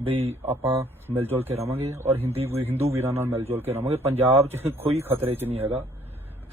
ਵੀ ਆਪਾਂ ਮਿਲ ਜੁਲ ਕੇ ਰਵਾਂਗੇ ਔਰ ਹਿੰਦੂ ਵੀਰਾਂ ਨਾਲ ਮਿਲ ਜੁਲ ਕੇ ਰਵਾਂਗੇ। ਪੰਜਾਬ 'ਚ ਕੋਈ ਖਤਰੇ 'ਚ ਨਹੀਂ ਹੈਗਾ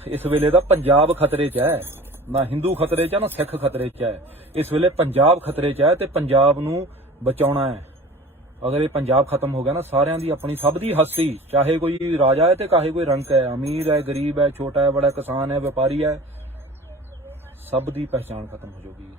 ਇਸ ਵੇਲੇ ਦਾ। ਪੰਜਾਬ ਖਤਰੇ 'ਚ ਹੈ, ਨਾ ਹਿੰਦੂ ਖਤਰੇ 'ਚ ਹੈ, ਨਾ ਸਿੱਖ ਖਤਰੇ 'ਚ ਹੈ। ਇਸ ਵੇਲੇ ਪੰਜਾਬ ਖਤਰੇ 'ਚ ਹੈ ਤੇ ਪੰਜਾਬ ਨੂੰ ਬਚਾਉਣਾ ਹੈ। ਅਗਰ ਇਹ ਪੰਜਾਬ ਖਤਮ ਹੋ ਗਿਆ ਨਾ, ਸਾਰਿਆਂ ਦੀ ਆਪਣੀ ਸਭ ਦੀ ਹਸਤੀ, ਚਾਹੇ ਕੋਈ ਰਾਜਾ ਹੈ ਤੇ ਚਾਹੇ ਕੋਈ ਰੰਕ ਹੈ, ਅਮੀਰ ਹੈ, ਗਰੀਬ ਹੈ, ਛੋਟਾ ਹੈ, ਬੜਾ, ਕਿਸਾਨ ਹੈ, ਵਪਾਰੀ ਹੈ, ਸਭ ਦੀ ਪਹਿਚਾਣ ਖਤਮ ਹੋ ਜਾਊਗੀ।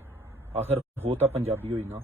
ਆਖਰ ਹੋ ਤਾਂ ਪੰਜਾਬੀ ਹੋਈ ਨਾ।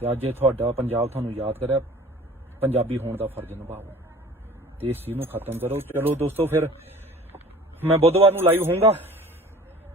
ਤੇ ਅੱਜ ਇਹ ਤੁਹਾਡਾ ਪੰਜਾਬ ਤੁਹਾਨੂੰ ਯਾਦ ਕਰਿਆ, ਪੰਜਾਬੀ ਹੋਣ ਦਾ ਫਰਜ਼ ਨਿਭਾਓ ਤੇ ਇਸ ਚੀਜ਼ ਨੂੰ ਖਤਮ ਕਰੋ। ਚਲੋ ਦੋਸਤੋ, ਫਿਰ ਮੈਂ ਬੁੱਧਵਾਰ ਨੂੰ ਲਾਈਵ ਹੋਊਂਗਾ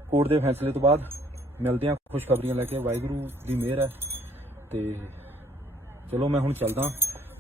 ਕੋਰਟ ਦੇ ਫੈਸਲੇ ਤੋਂ ਬਾਅਦ। ਮਿਲਦੇ ਹਾਂ ਖੁਸ਼ਖਬਰੀਆਂ ਲੈ ਕੇ। ਵਾਹਿਗੁਰੂ ਦੀ ਮਿਹਰ ਹੈ ਤੇ ਚਲੋ ਮੈਂ ਹੁਣ ਚੱਲਦਾ।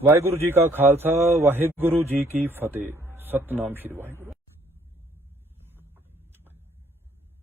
ਵਾਹਿਗੁਰੂ ਜੀ ਕਾ ਖਾਲਸਾ, ਵਾਹਿਗੁਰੂ ਜੀ ਕੀ ਫਤਿਹ। ਸਤਨਾਮ ਸ਼੍ਰੀ ਵਾਹਿਗੁਰੂ।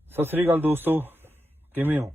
ਸਤਿ ਸ੍ਰੀ ਅਕਾਲ ਦੋਸਤੋ, ਕਿਵੇਂ ਹੋ?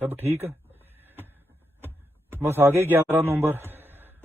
ਸਭ ਠੀਕ? ਬਸ ਆ ਗਏ 11 ਨਵੰਬਰ,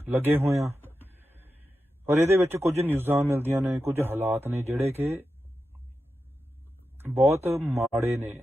ਲੱਗੇ ਹੋਏ ਆ। ਪਰ ਇਹਦੇ ਵਿੱਚ ਕੁਝ ਨਿਊਜ਼ਾਂ ਮਿਲਦੀਆਂ ਨੇ, ਕੁਝ ਹਾਲਾਤ ਨੇ ਜਿਹੜੇ ਕਿ ਬਹੁਤ ਮਾੜੇ ਨੇ।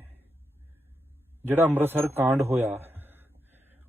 ਜਿਹੜਾ ਅੰਮ੍ਰਿਤਸਰ ਕਾਂਡ ਹੋਇਆ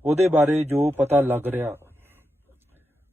ਉਹਦੇ ਬਾਰੇ ਜੋ ਪਤਾ ਲੱਗ ਰਿਹਾ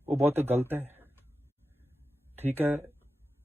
ਉਹ ਬਹੁਤ ਗਲਤ ਹੈ, ਠੀਕ ਹੈ।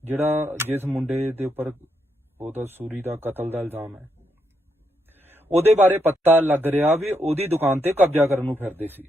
ਜਿਹੜਾ ਜਿਸ ਮੁੰਡੇ ਦੇ ਉੱਪਰ ਉਹਦਾ ਸੂਰੀ ਦਾ ਕਤਲ ਦਾ ਇਲਜ਼ਾਮ ਹੈ, ਉਹਦੇ ਬਾਰੇ ਪਤਾ ਲੱਗ ਰਿਹਾ ਵੀ ਉਹਦੀ ਦੁਕਾਨ ਤੇ ਕਬਜ਼ਾ ਕਰਨ ਨੂੰ ਫਿਰਦੇ ਸੀ।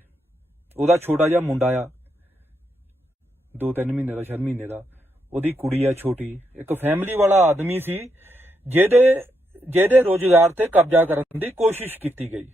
ਉਹਦਾ ਛੋਟਾ ਜਿਹਾ ਮੁੰਡਾ ਆ, 2-3 ਮਹੀਨੇ ਦਾ, ਸ਼ਾਇਦ ਮਹੀਨੇ ਦਾ। ਉਹਦੀ ਕੁੜੀ ਆ ਛੋਟੀ। ਇੱਕ ਫੈਮਿਲੀ ਵਾਲਾ ਆਦਮੀ ਸੀ ਜਿਹਦੇ ਰੋਜ਼ਗਾਰ ਤੇ ਕਬਜ਼ਾ ਕਰਨ ਦੀ ਕੋਸ਼ਿਸ਼ ਕੀਤੀ ਗਈ।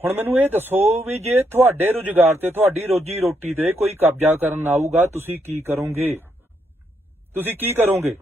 ਹੁਣ ਮੈਨੂੰ ਇਹ ਦੱਸੋ ਵੀ ਜੇ ਤੁਹਾਡੇ ਰੁਜ਼ਗਾਰ ਤੇ, ਤੁਹਾਡੀ ਰੋਜੀ ਰੋਟੀ ਤੇ ਕੋਈ ਕਬਜ਼ਾ ਕਰਨ ਆਊਗਾ, ਤੁਸੀਂ ਕੀ ਕਰੋਗੇ? ਤੁਸੀਂ ਕੀ ਕਰੋਗੇ?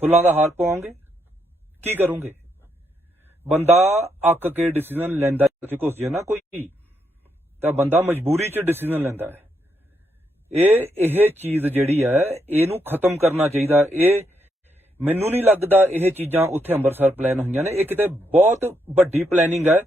ਫੁੱਲਾਂ ਦਾ ਹਾਰ ਪਾਓਗੇ? ਕੀ ਕਰੋਗੇ? ਬੰਦਾ ਅੱਕ ਕੇ ਡਿਸੀਜਨ ਲੈਂਦਾ, ਘੁਸ ਜੇ ਨਾ ਕੋਈ, ਤਾਂ ਬੰਦਾ ਮਜਬੂਰੀ 'ਚ ਡਿਸੀਜਨ ਲੈਂਦਾ ਹੈ। ਇਹ ਚੀਜ਼ ਜਿਹੜੀ ਹੈ, ਇਹਨੂੰ ਖਤਮ ਕਰਨਾ ਚਾਹੀਦਾ। ਇਹ ਮੈਨੂੰ ਨਹੀਂ ਲੱਗਦਾ ਇਹ ਚੀਜ਼ਾਂ ਉੱਥੇ ਅੰਮ੍ਰਿਤਸਰ ਪਲਾਨ ਹੋਈਆਂ ਨੇ। ਇਹ ਕਿਤੇ ਬਹੁਤ ਵੱਡੀ ਪਲੈਨਿੰਗ ਹੈ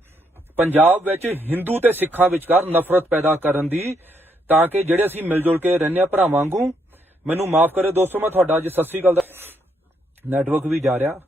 ਪੰਜਾਬ ਵਿੱਚ ਹਿੰਦੂ ਤੇ ਸਿੱਖਾਂ ਵਿਚਕਾਰ ਨਫ਼ਰਤ ਪੈਦਾ ਕਰਨ ਦੀ, ਤਾਂ ਕਿ ਜਿਹੜੇ ਅਸੀਂ ਮਿਲ ਜੁਲ ਕੇ ਰਹਿੰਦੇ ਆ ਭਰਾਵਾਂ ਵਾਂਗੂ। ਮੈਨੂੰ ਮਾਫ ਕਰਿਓ ਦੋਸਤੋ, ਮੈਂ ਤੁਹਾਡਾ ਅੱਜ ਸਤਿ ਸ੍ਰੀ ਅਕਾਲ ਦਾ ਨੈਟਵਰਕ ਵੀ ਜਾ ਰਿਹਾ।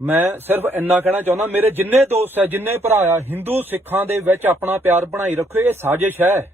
ਮੈਂ ਸਿਰਫ ਇੰਨਾ ਕਹਿਣਾ ਚਾਹੁੰਦਾ, ਮੇਰੇ ਜਿੰਨੇ ਦੋਸਤ ਹੈ, ਜਿੰਨੇ ਭਰਾ ਆ, ਹਿੰਦੂ ਸਿੱਖਾਂ ਦੇ ਵਿੱਚ ਆਪਣਾ ਪਿਆਰ ਬਣਾਈ ਰੱਖੋ। ਇਹ ਸਾਜ਼ਿਸ਼ ਹੈ,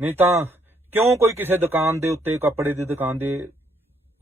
ਨਹੀਂ ਤਾਂ ਕਿਉਂ ਕੋਈ ਕਿਸੇ ਦੁਕਾਨ ਦੇ ਉੱਤੇ, ਕੱਪੜੇ ਦੀ ਦੁਕਾਨ ਦੇ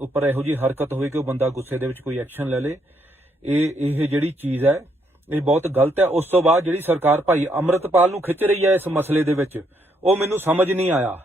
ਉੱਪਰ ਇਹੋ ਜਿਹੀ ਹਰਕਤ ਹੋਈ ਕਿ ਉਹ ਬੰਦਾ ਗੁੱਸੇ ਦੇ ਵਿੱਚ ਕੋਈ ਐਕਸ਼ਨ ਲੈ ਲੇ। ਇਹ ਜਿਹੜੀ ਚੀਜ਼ ਹੈ, ਇਹ ਬਹੁਤ ਗਲਤ ਹੈ। ਉਸ ਤੋਂ ਬਾਅਦ ਜਿਹੜੀ ਸਰਕਾਰ ਭਾਈ ਅੰਮ੍ਰਿਤਪਾਲ ਨੂੰ ਖਿੱਚ ਰਹੀ ਹੈ ਇਸ ਮਸਲੇ ਦੇ ਵਿੱਚ, ਉਹ ਮੈਨੂੰ ਸਮਝ ਨਹੀਂ ਆਇਆ।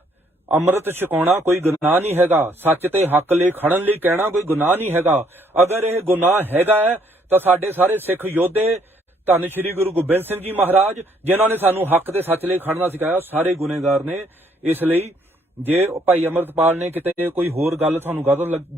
ਅੰਮ੍ਰਿਤ ਛਕਾਉਣਾ ਕੋਈ ਗੁਨਾਹ ਨਹੀਂ ਹੈਗਾ, ਸੱਚ ਤੇ ਹੱਕ ਲਈ ਖੜਨ ਲਈ ਕਹਿਣਾ ਕੋਈ ਗੁਨਾਹ ਨਹੀਂ ਹੈਗਾ। ਅਗਰ ਇਹ ਗੁਨਾਹ ਹੈਗਾ ਹੈ ਤਾਂ ਸਾਡੇ ਸਾਰੇ ਸਿੱਖ ਯੋਧੇ, ਧੰਨ ਸ਼੍ਰੀ ਗੁਰੂ ਗੋਬਿੰਦ ਸਿੰਘ ਜੀ ਮਹਾਰਾਜ, ਜਿਨ੍ਹਾਂ ਨੇ ਸਾਨੂੰ ਹੱਕ ਤੇ ਸੱਚ ਲਈ ਖੜਨਾ ਸਿਖਾਇਆ, ਸਾਰੇ ਗੁਨੇਗਾਰ ਨੇ। ਇਸ ਲਈ ਜੇ ਭਾਈ ਅੰਮ੍ਰਿਤਪਾਲ ਨੇ ਕਿਤੇ ਕੋਈ ਹੋਰ ਗੱਲ ਤੁਹਾਨੂੰ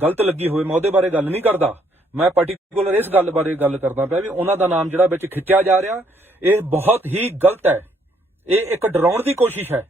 ਗਲਤ ਲੱਗੀ ਹੋਵੇ, ਮੈਂ ਉਹਦੇ ਬਾਰੇ ਗੱਲ ਨਹੀਂ ਕਰਦਾ। ਮੈਂ ਪਾਰਟਿਕੂਲਰ ਇਸ ਗੱਲ ਬਾਰੇ ਗੱਲ ਕਰਦਾ ਪਿਆ ਵੀ ਉਹਨਾਂ ਦਾ ਨਾਮ ਜਿਹੜਾ ਵਿੱਚ ਖਿੱਚਿਆ ਜਾ ਰਿਹਾ, ਇਹ ਬਹੁਤ ਹੀ ਗਲਤ ਹੈ। ਇਹ ਇੱਕ ਡਰਾਉਣ ਦੀ ਕੋਸ਼ਿਸ਼ ਹੈ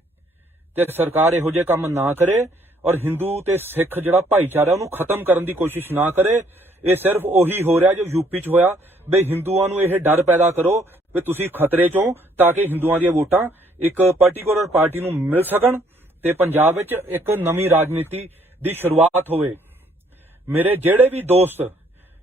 ਤੇ ਸਰਕਾਰ ਇਹੋ ਜਿਹੇ ਕੰਮ ਨਾ ਕਰੇ ਔਰ ਹਿੰਦੂ ਤੇ ਸਿੱਖ ਜਿਹੜਾ ਭਾਈਚਾਰਾ ਉਹਨੂੰ ਖਤਮ ਕਰਨ ਦੀ ਕੋਸ਼ਿਸ਼ ਨਾ ਕਰੇ। ਇਹ ਸਿਰਫ ਉਹੀ ਹੋ ਰਿਹਾ ਜੋ ਯੂਪੀ 'ਚ ਹੋਇਆ, ਬਈ ਹਿੰਦੂਆਂ ਨੂੰ ਇਹ ਡਰ ਪੈਦਾ ਕਰੋ ਵੀ ਤੁਸੀਂ ਖਤਰੇ 'ਚੋਂ, ਤਾਂ ਕਿ ਹਿੰਦੂਆਂ ਦੀਆਂ ਵੋਟਾਂ ਇੱਕ ਪਾਰਟਿਕੂਲਰ ਪਾਰਟੀ ਨੂੰ ਮਿਲ ਸਕਣ ਤੇ ਪੰਜਾਬ ਵਿੱਚ ਇੱਕ ਨਵੀਂ ਰਾਜਨੀਤੀ ਦੀ ਸ਼ੁਰੂਆਤ ਹੋਵੇ। ਮੇਰੇ ਜਿਹੜੇ ਵੀ ਦੋਸਤ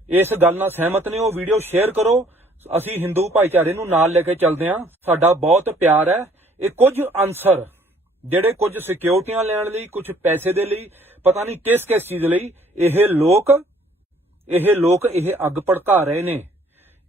ਇਸ ਗੱਲ ਨਾਲ ਸਹਿਮਤ ਨੇ, ਉਹ ਵੀਡੀਓ ਸ਼ੇਅਰ ਕਰੋ। ਅਸੀਂ ਹਿੰਦੂ ਭਾਈਚਾਰੇ ਨੂੰ ਨਾਲ ਲੈ ਕੇ ਚੱਲਦੇ ਹਾਂ, ਸਾਡਾ ਬਹੁਤ ਪਿਆਰ ਹੈ। ਇਹ ਕੁਝ ਅਨਸਰ ਜਿਹੜੇ ਕੁਝ ਸਿਕਿਉਰਟੀਆਂ ਲੈਣ ਲਈ, ਕੁਝ ਪੈਸੇ ਦੇ ਲਈ, ਪਤਾ ਨਹੀਂ ਕਿਸ ਚੀਜ਼ ਲਈ ਇਹ ਲੋਕ ਇਹ ਅੱਗ ਭੜਕਾ ਰਹੇ ਨੇ।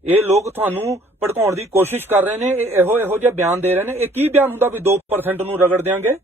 ਇਹ ਲੋਕ ਤੁਹਾਨੂੰ ਭੜਕਾਉਣ ਦੀ ਕੋਸ਼ਿਸ਼ ਕਰ ਰਹੇ ਨੇ। ਇਹੋ ਜਿਹੇ ਬਿਆਨ ਦੇ ਰਹੇ ਨੇ। ਇਹ ਕੀ ਬਿਆਨ ਹੁੰਦਾ ਵੀ 2% ਨੂੰ ਰਗੜ ਦਿਆਂਗੇ?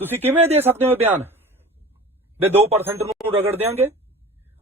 ਤੁਸੀਂ ਕਿਵੇਂ ਦੇ ਸਕਦੇ ਹੋ ਬਿਆਨ ਵੀ 2% ਨੂੰ ਰਗੜ ਦਿਆਂਗੇ?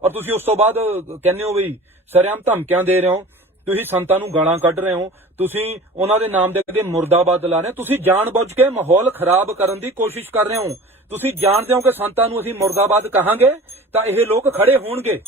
ਔਰ ਤੁਸੀਂ ਉਸ ਤੋਂ ਬਾਅਦ ਕਹਿੰਦੇ ਹੋ ਵੀ ਸਰੇਆਮ ਧਮਕੀਆਂ ਦੇ ਰਹੇ ਹੋ, ਤੁਸੀਂ ਸੰਤਾਂ ਨੂੰ ਗਾਲਾਂ ਕੱਢ ਰਹੇ ਹੋ, ਤੁਸੀਂ ਉਹਨਾਂ ਦੇ ਨਾਮ ਦੇ ਅੱਗੇ ਮੁਰਦਾਬਾਦ ਲਾ ਰਹੇ ਹੋ, ਤੁਸੀਂ ਜਾਣਬੁੱਝ ਕੇ ਮਾਹੌਲ ਖਰਾਬ ਕਰਨ ਦੀ ਕੋਸ਼ਿਸ਼ ਕਰ ਰਹੇ ਹੋ। ਤੁਸੀਂ ਜਾਣਦੇ ਹੋ ਕਿ ਸੰਤਾਂ ਨੂੰ ਅਸੀਂ ਮੁਰਦਾਬਾਦ ਕਹਾਂਗੇ ਤਾਂ ਇਹ ਲੋਕ ਖੜੇ ਹੋਣਗੇ।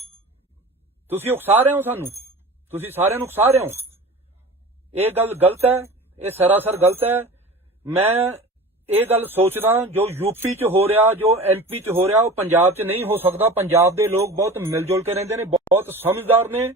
ਤੁਸੀਂ ਉਕਸਾ ਰਹੇ ਹੋ ਸਾਨੂੰ, ਤੁਸੀਂ ਸਾਰਿਆਂ ਨੂੰ ਉਕਸਾ ਰਹੇ ਹੋ। ਇਹ ਗੱਲ ਗਲਤ ਹੈ, ਇਹ ਸਰਾਸਰ ਗਲਤ ਹੈ। ਮੈਂ ਇਹ ਗੱਲ ਸੋਚਦਾ ਜੋ ਯੂਪੀ 'ਚ ਹੋ ਰਿਹਾ, ਜੋ ਐਮਪੀ 'ਚ ਹੋ ਰਿਹਾ, ਉਹ ਪੰਜਾਬ 'ਚ ਨਹੀਂ ਹੋ ਸਕਦਾ। ਪੰਜਾਬ ਦੇ ਲੋਕ ਬਹੁਤ ਮਿਲ ਜੁਲ ਕੇ ਰਹਿੰਦੇ ਨੇ, ਬਹੁਤ ਸਮਝਦਾਰ ਨੇ,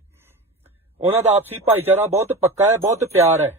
ਉਹਨਾਂ ਦਾ ਆਪਸੀ ਭਾਈਚਾਰਾ ਬਹੁਤ ਪੱਕਾ ਹੈ, ਬਹੁਤ ਪਿਆਰ ਹੈ।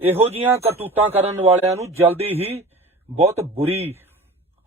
ਇਹੋ ਜੀਆਂ ਕਰਤੂਤਾਂ ਕਰਨ ਵਾਲਿਆਂ ਨੂੰ ਜਲਦੀ ਹੀ ਬਹੁਤ ਬੁਰੀ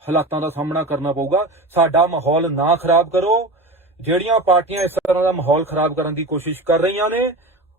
ਹਾਲਾਤਾਂ ਦਾ ਸਾਹਮਣਾ ਕਰਨਾ ਪਊਗਾ। ਸਾਡਾ ਮਾਹੌਲ ਨਾ ਖਰਾਬ ਕਰੋ। ਜਿਹੜੀਆਂ ਪਾਰਟੀਆਂ ਇਸ ਤਰ੍ਹਾਂ ਦਾ ਮਾਹੌਲ ਖਰਾਬ ਕਰਨ ਦੀ ਕੋਸ਼ਿਸ਼ ਕਰ ਰਹੀਆਂ ਨੇ,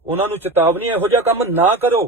ਉਹਨਾਂ ਨੂੰ ਚੇਤਾਵਨੀ, ਇਹੋ ਜਿਹਾ ਕੰਮ ਨਾ ਕਰੋ।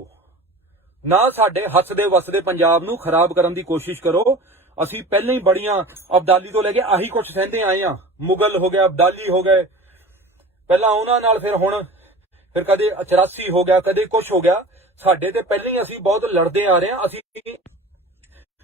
ਨਾ ਸਾਡੇ ਹੱਸਦੇ ਵਸਦੇ ਪੰਜਾਬ ਨੂੰ ਖਰਾਬ ਕਰਨ ਦੀ ਕੋਸ਼ਿਸ਼ ਕਰੋ। ਅਸੀਂ ਪਹਿਲਾਂ ਹੀ ਬੜੀਆਂ ਅਬਦਾਲੀ ਤੋਂ ਲੈ ਕੇ ਆਹੀ ਕੁਝ ਸਹਿੰਦੇ ਆਏ ਆ। ਮੁਗਲ ਹੋ ਗਿਆ, ਅਬਦਾਲੀ ਹੋ ਗਏ, ਪਹਿਲਾਂ ਉਹਨਾਂ ਨਾਲ, ਫਿਰ ਕਦੇ 84 ਹੋ ਗਿਆ, ਕਦੇ ਕੁਝ ਹੋ ਗਿਆ। ਸਾਡੇ ਤੇ ਪਹਿਲਾਂ ਹੀ ਅਸੀਂ ਬਹੁਤ ਲੜਦੇ ਆ ਰਹੇ ਹਾਂ।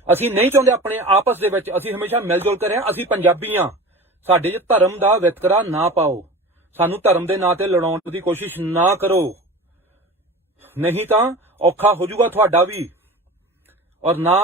ਅਸੀਂ ਨਹੀਂ ਚਾਹੁੰਦੇ ਆਪਣੇ ਆਪਸ ਦੇ ਵਿੱਚ, ਅਸੀਂ ਹਮੇਸ਼ਾ ਮਿਲ ਜੁਲ ਕੇ ਰਹੇ ਹਾਂ। ਅਸੀਂ ਪੰਜਾਬੀ ਹਾਂ, ਸਾਡੇ 'ਚ ਧਰਮ ਦਾ ਵਿਤਕਰਾ ਨਾ ਪਾਓ। ਸਾਨੂੰ ਧਰਮ ਦੇ ਨਾਂ ਤੇ ਲੜਾਉਣ ਦੀ ਕੋਸ਼ਿਸ਼ ਨਾ ਕਰੋ, ਨਹੀਂ ਤਾਂ ਔਖਾ ਹੋ ਜਾਊਗਾ ਤੁਹਾਡਾ ਵੀ। ਔਰ ਨਾ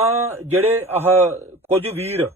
ਜਿਹੜੇ ਕੁਝ ਵੀਰ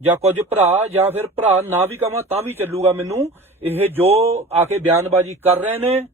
ਜਾਂ ਕੁਝ ਭਰਾ, ਜਾਂ ਫਿਰ ਭਰਾ ਨਾ ਵੀ ਕਵਾਂ ਤਾਂ ਵੀ ਚੱਲੂਗਾ ਮੈਨੂੰ, ਇਹ ਜੋ ਆ ਕੇ ਬਿਆਨਬਾਜ਼ੀ ਕਰ ਰਹੇ ਨੇ,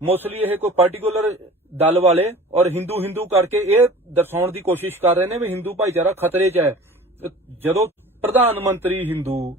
ਮੋਸਟਲੀ ਇਹ ਕੋਈ ਪਾਰਟਿਕੂਲਰ ਦਲ ਵਾਲੇ ਔਰ ਹਿੰਦੂ ਕਰਕੇ ਇਹ ਦਰਸਾਉਣ ਦੀ ਕੋਸ਼ਿਸ਼ ਕਰ ਰਹੇ ਨੇ ਵੀ ਹਿੰਦੂ ਭਾਈਚਾਰਾ ਖਤਰੇ 'ਚ ਹੈ। ਜਦੋਂ ਪ੍ਰਧਾਨ ਮੰਤਰੀ ਹਿੰਦੂ,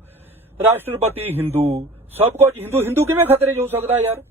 ਰਾਸ਼ਟਰਪਤੀ ਹਿੰਦੂ, ਸਭ ਕੁਝ ਹਿੰਦੂ ਕਿਵੇਂ ਖਤਰੇ 'ਚ ਹੋ ਸਕਦਾ ਯਾਰ?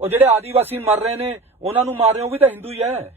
ਉਹ ਜਿਹੜੇ ਆਦੀਵਾਸੀ ਮਰ ਰਹੇ ਨੇ, ਉਹਨਾਂ ਨੂੰ ਮਾਰ ਰਹੇ ਹੋ ਵੀ ਤਾਂ ਹਿੰਦੂ ਹੀ ਹੈ,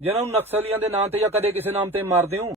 ਜਿਹਨਾਂ ਨੂੰ ਨਕਸਲੀਆਂ ਦੇ ਨਾਂ ਤੇ ਜਾਂ ਕਦੇ ਕਿਸੇ ਨਾਮ ਤੇ ਮਾਰਦੇ ਹੋ।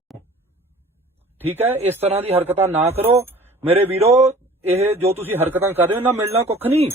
ਠੀਕ ਹੈ, ਇਸ ਤਰ੍ਹਾਂ ਦੀ ਹਰਕਤਾਂ ਨਾ ਕਰੋ ਮੇਰੇ ਵੀਰੋ। ਇਹ ਜੋ ਤੁਸੀਂ ਹਰਕਤਾਂ ਕਰ ਰਹੇ ਹੋ ਨਾ, ਮਿਲਣਾ ਕੁੱਖ ਨਹੀਂ।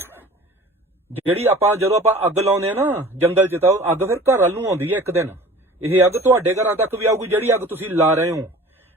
ਜਿਹੜੀ ਜਦੋਂ ਆਪਾਂ ਅੱਗ ਲਾਉਂਦੇ ਆ ਨਾ ਜੰਗਲ 'ਚ, ਤਾਂ ਅੱਗ ਫਿਰ ਘਰ ਵੱਲ ਨੂੰ ਆਉਂਦੀ ਹੈ ਇੱਕ ਦਿਨ। ਇਹ ਅੱਗ ਤੁਹਾਡੇ ਘਰਾਂ ਤੱਕ ਵੀ ਆਊਗੀ। ਜਿਹੜੀ ਅੱਗ ਤੁਸੀਂ ਲਾ ਰਹੇ ਹੋ,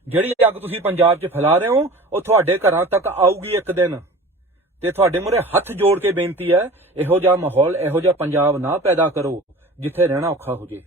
ਜਿਹੜੀ ਅੱਗ ਤੁਸੀਂ ਪੰਜਾਬ 'ਚ ਫੈਲਾ ਰਹੇ ਹੋ, ਉਹ ਤੁਹਾਡੇ ਘਰਾਂ ਤੱਕ ਆਊਗੀ ਇੱਕ ਦਿਨ। ਤੇ ਤੁਹਾਡੇ ਮੂਹਰੇ ਹੱਥ ਜੋੜ ਕੇ ਬੇਨਤੀ ਹੈ, ਇਹੋ ਜਿਹਾ ਮਾਹੌਲ, ਇਹੋ ਜਿਹਾ ਪੰਜਾਬ ਨਾ ਪੈਦਾ ਕਰੋ ਜਿੱਥੇ ਰਹਿਣਾ ਔਖਾ ਹੋ ਜੇ।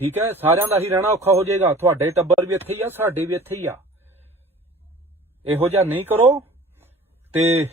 ਠੀਕ ਹੈ, ਸਾਰਿਆਂ ਦਾ ਹੀ ਰਹਿਣਾ ਔਖਾ ਹੋ ਜਾਏਗਾ। ਤੁਹਾਡੇ ਟੱਬਰ ਵੀ ਇੱਥੇ ਹੀ ਆ, ਸਾਡੇ ਵੀ ਇੱਥੇ ਹੀ ਆ। ਇਹੋ ਜਿਹਾ ਨਹੀਂ ਕਰੋ। ਤੇ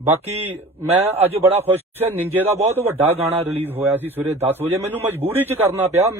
ਬਾਕੀ ਮੈਂ ਅੱਜ ਬੜਾ ਖੁਸ਼ ਹਾਂ, ਨਿੰਜੇ ਦਾ ਬਹੁਤ ਵੱਡਾ ਗਾਣਾ ਰਿਲੀਜ਼ ਹੋਇਆ ਸੀ ਸਵੇਰੇ 10 ਵਜੇ। ਮੈਨੂੰ ਮਜਬੂਰੀ 'ਚ ਕਰਨਾ ਪਿਆ,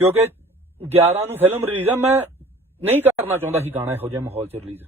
ਕਿਉਂਕਿ 11 ਨੂੰ ਫਿਲਮ ਰਿਲੀਜ਼ ਆ। ਮੈਂ ਨਹੀਂ ਕਰਨਾ ਚਾਹੁੰਦਾ ਸੀ ਗਾਣਾ ਇਹੋ ਜਿਹੇ ਮਾਹੌਲ 'ਚ ਰਿਲੀਜ਼,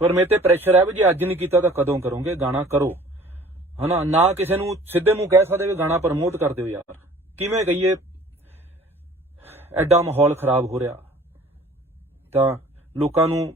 ਪਰ ਮੇਰੇ ਤੇ ਪ੍ਰੈਸ਼ਰ ਹੈ ਵੀ ਜੇ ਅੱਜ ਨਹੀਂ ਕੀਤਾ ਤਾਂ ਕਦੋਂ ਕਰੋਗੇ? ਗਾਣਾ ਕਰੋ, ਹਨਾ। ਨਾ ਕਿਸੇ ਨੂੰ ਸਿੱਧੇ ਮੂੰਹ ਕਹਿ ਸਕਦੇ ਵੀ ਗਾਣਾ ਪ੍ਰਮੋਟ ਕਰ ਦਿਓ ਯਾਰ, ਕਿਵੇਂ ਕਹੀਏ? ਐਡਾ ਮਾਹੌਲ ਖਰਾਬ ਹੋ ਰਿਹਾ ਤਾਂ ਲੋਕਾਂ ਨੂੰ।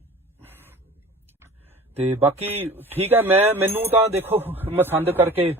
ਤੇ ਬਾਕੀ ਠੀਕ ਹੈ, ਮੈਨੂੰ ਤਾਂ ਦੇਖੋ ਮਸੰਦ ਕਰਕੇ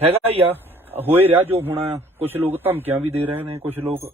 ਹੈਗਾ ਹੀ ਆ, ਹੋਏ ਰਿਹਾ ਜੋ ਹੋਣਾ। ਕੁਝ ਲੋਕ ਧਮਕੀਆਂ ਵੀ ਦੇ ਰਹੇ ਨੇ, ਕੁਝ ਲੋਕ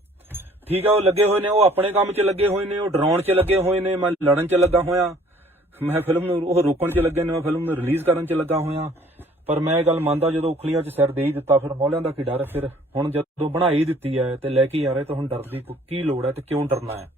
ਠੀਕ ਹੈ ਉਹ ਲੱਗੇ ਹੋਏ ਨੇ, ਉਹ ਆਪਣੇ ਕੰਮ 'ਚ ਲੱਗੇ ਹੋਏ ਨੇ, ਉਹ ਡਰਾਉਣ 'ਚ ਲੱਗੇ ਹੋਏ ਨੇ, ਮੈਂ ਲੜਨ 'ਚ ਲੱਗਾ ਹੋਇਆ, ਮੈਂ ਫਿਲਮ ਨੂੰ ਉਹ ਰੋਕਣ 'ਚ ਲੱਗੇ ਨੇ, ਮੈਂ ਫਿਲਮ ਨੂੰ ਰਿਲੀਜ਼ ਕਰਨ 'ਚ ਲੱਗਾ ਹੋਇਆ। ਪਰ ਮੈਂ ਇਹ ਗੱਲ ਮੰਨਦਾ, ਜਦੋਂ ਉਖਲੀਆਂ 'ਚ ਸਿਰ ਦੇ ਹੀ ਦਿੱਤਾ, ਫਿਰ ਮੌਲਿਆਂ ਦਾ ਕੀ ਡਰ? ਫਿਰ ਹੁਣ ਜਦੋਂ ਬਣਾਈ ਦਿੱਤੀ ਹੈ ਤੇ ਲੈ ਕੇ ਆ ਰਹੇ, ਤਾਂ ਹੁਣ ਡਰ ਦੀ ਕੀ ਲੋੜ ਹੈ ਤੇ ਕਿਉਂ ਡਰਨਾ ਹੈ?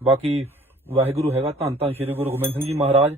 ਬਾਕੀ ਵਾਹਿਗੁਰੂ ਹੈਗਾ, ਧੰਨ ਧੰਨ ਸ਼੍ਰੀ ਗੁਰੂ ਗੋਬਿੰਦ ਸਿੰਘ ਜੀ ਮਹਾਰਾਜ,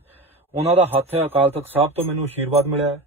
ਉਹਨਾਂ ਦਾ ਹੱਥ ਹੈ। ਅਕਾਲ ਤਖਤ ਸਾਹਿਬ ਤੋਂ ਮੈਨੂੰ ਆਸ਼ੀਰਵਾਦ ਮਿਲਿਆ ਹੈ।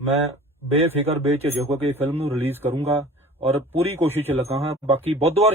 ਮੈਂ ਬੇਫਿਕਰ ਬੇਝਿਜਕ ਹੋ ਕੇ ਫਿਲਮ ਨੂੰ ਰਿਲੀਜ਼ ਕਰੂੰਗਾ ਔਰ ਪੂਰੀ ਕੋਸ਼ਿਸ਼ 'ਚ ਲੱਗਾ ਹਾਂ। ਬਾਕੀ ਬੁੱਧਵਾਰ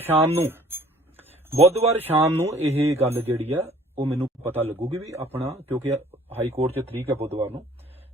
ਸ਼ਾਮ ਨੂੰ ਇਹ ਗੱਲ ਜਿਹੜੀ ਆ ਉਹ ਮੈਨੂੰ ਪਤਾ ਲੱਗੂਗੀ ਵੀ ਆਪਣਾ, ਕਿਉਂਕਿ ਹਾਈ ਕੋਰਟ 'ਚ ਤਰੀਕ ਹੈ ਬੁੱਧਵਾਰ ਨੂੰ।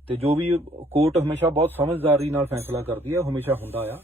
ਤੇ ਜੋ ਵੀ ਕੋਰਟ ਹਮੇਸ਼ਾ ਬਹੁਤ ਸਮਝਦਾਰੀ ਨਾਲ ਫੈਸਲਾ ਕਰਦੀ ਹੈ, ਹਮੇਸ਼ਾ ਹੁੰਦਾ ਆ।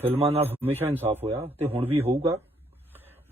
ਫਿਲਮਾਂ ਨਾਲ ਹਮੇਸ਼ਾ ਇਨਸਾਫ ਹੋਇਆ ਤੇ ਹੁਣ ਵੀ ਹੋਊਗਾ।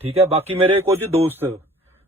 ਠੀਕ ਹੈ, ਬਾਕੀ ਮੇਰੇ ਕੁਝ ਦੋਸਤ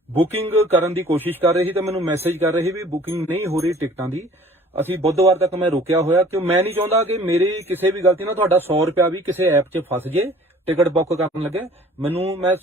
ਬੁਕਿੰਗ ਕਰਨ ਦੀ ਕੋਸ਼ਿਸ਼ ਕਰ ਰਹੇ ਸੀ ਤੇ ਮੈਨੂੰ ਮੈਸੇਜ ਕਰ ਰਹੇ ਸੀ ਵੀ ਬੁਕਿੰਗ ਨਹੀਂ ਹੋ ਰਹੀ ਟਿਕਟਾਂ ਦੀ। ਅਸੀਂ ਬੁੱਧਵਾਰ ਤੱਕ ਮੈਂ ਰੋਕਿਆ ਹੋਇਆ, ਕਿਉਂ ਮੈਂ ਨਹੀਂ ਚਾਹੁੰਦਾ ਕਿ ਮੇਰੀ ਕਿਸੇ ਵੀ ਗਲਤੀ ਨਾਲ ਤੁਹਾਡਾ 100 ਰੁਪਇਆ ਵੀ ਕਿਸੇ ਐਪ 'ਚ ਫਸ ਜੇ ਟਿਕਟ ਬੁੱਕ ਕਰਨ ਲੱਗੇ। ਮੈਂ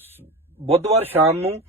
ਬੁੱਧਵਾਰ ਸ਼ਾਮ ਨੂੰ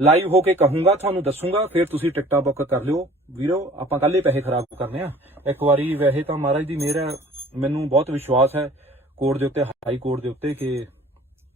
ਲਾਈਵ ਹੋ ਕੇ ਕਹੂੰਗਾ, ਤੁਹਾਨੂੰ ਦੱਸੂਗਾ, ਫਿਰ ਤੁਸੀਂ ਟਿਕਟਾਂ ਬੁੱਕ ਕਰ ਲਿਓ ਵੀਰੋ। ਆਪਾਂ ਕੱਲ ਹੀ ਪੈਸੇ ਖਰਾਬ ਕਰਨੇ ਆ ਇੱਕ ਵਾਰੀ। ਵੈਸੇ ਤਾਂ ਮਹਾਰਾਜ ਦੀ ਮਿਹਰ ਹੈ, ਮੈਨੂੰ ਬਹੁਤ ਵਿਸ਼ਵਾਸ ਹੈ ਕੋਰਟ ਦੇ ਉੱਤੇ, ਹਾਈ ਕੋਰਟ ਦੇ ਉੱਤੇ, ਕਿ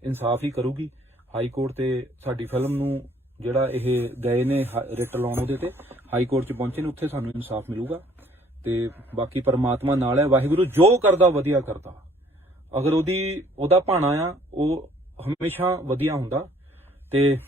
ਇਨਸਾਫ ਹੀ ਕਰੂਗੀ ਹਾਈ ਕੋਰਟ। ਤੇ ਸਾਡੀ ਫਿਲਮ ਨੂੰ ਜਿਹੜਾ ਇਹ ਗਏ ਨੇ ਰਿਟ ਲਾਉਣ, ਉਹਦੇ ਤੇ ਹਾਈ ਕੋਰਟ 'ਚ ਪਹੁੰਚੇ ਨੇ, ਉੱਥੇ ਸਾਨੂੰ ਇਨਸਾਫ ਮਿਲੂਗਾ। ਤੇ ਬਾਕੀ ਪਰਮਾਤਮਾ ਨਾਲ ਹੈ, ਵਾਹਿਗੁਰੂ ਜੋ ਕਰਦਾ ਵਧੀਆ ਕਰਦਾ। ਅਗਰ ਉਹਦਾ ਭਾਣਾ ਆ ਉਹ ਹਮੇਸ਼ਾ ਵਧੀਆ ਹੁੰਦਾ। ਤੇ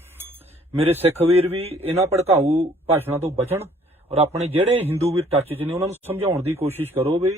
ਮੇਰੇ ਸਿੱਖ ਵੀਰ ਵੀ ਇਹਨਾਂ ਭੜਕਾਊ ਭਾਸ਼ਣਾਂ ਤੋਂ ਬਚਣ ਔਰ ਆਪਣੇ ਜਿਹੜੇ ਹਿੰਦੂ ਵੀਰ ਟੱਚ 'ਚ ਨੇ ਉਹਨਾਂ ਨੂੰ ਸਮਝਾਉਣ ਦੀ ਕੋਸ਼ਿਸ਼ ਕਰੋ ਵੀ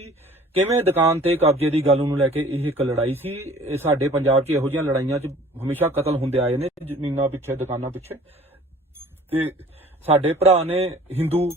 ਕਿਵੇਂ ਦੁਕਾਨ ਤੇ ਕਬਜ਼ੇ ਦੀ ਗੱਲ ਨੂੰ ਲੈ ਕੇ ਇਹ ਇੱਕ ਲੜਾਈ ਸੀ। ਇਹ ਸਾਡੇ ਪੰਜਾਬ 'ਚ ਇਹੋ ਜਿਹੀਆਂ ਲੜਾਈਆਂ 'ਚ ਹਮੇਸ਼ਾ ਕਤਲ ਹੁੰਦੇ ਆਏ ਨੇ, ਜ਼ਮੀਨਾਂ ਪਿੱਛੇ, ਦੁਕਾਨਾਂ ਪਿੱਛੇ। ਤੇ ਸਾਡੇ ਭਰਾ ਨੇ ਹਿੰਦੂ,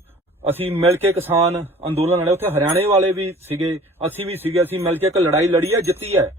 ਅਸੀਂ ਮਿਲ ਕੇ ਕਿਸਾਨ ਅੰਦੋਲਨ ਲੜੇ, ਉੱਥੇ ਹਰਿਆਣੇ ਵਾਲੇ ਵੀ ਸੀਗੇ, ਅਸੀਂ ਵੀ ਸੀਗੇ, ਅਸੀਂ ਮਿਲ ਕੇ ਇੱਕ ਲੜਾਈ ਲੜੀ ਹੈ, ਜਿੱਤੀ ਹੈ।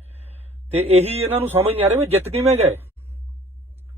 ਤੇ ਇਹੀ ਇਹਨਾਂ ਨੂੰ ਸਮਝ ਨਹੀਂ ਆ ਰਿਹਾ ਵੀ ਜਿੱਤ ਕਿਵੇਂ ਗਏ।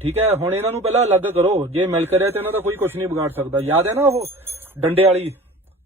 ਠੀਕ ਹੈ, ਹੁਣ ਇਹਨਾਂ ਨੂੰ ਪਹਿਲਾਂ ਅਲੱਗ ਕਰੋ। ਜੇ ਮਿਲ ਕੇ ਰਹੇ ਤੇ ਇਹਨਾਂ ਦਾ ਕੋਈ ਕੁਝ ਨਹੀਂ ਵਿਗਾੜ ਸਕਦਾ। ਯਾਦ ਹੈ ਨਾ ਉਹ ਡੰਡੇ ਵਾਲੀ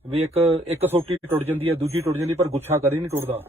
ਵੀ ਇੱਕ ਸੋਟੀ ਟੁੱਟ ਜਾਂਦੀ ਹੈ, ਦੂਜੀ ਟੁੱਟ ਜਾਂਦੀ, ਪਰ ਗੁੱਛਾ ਕਦੇ ਨਹੀਂ ਟੁੱਟਦਾ।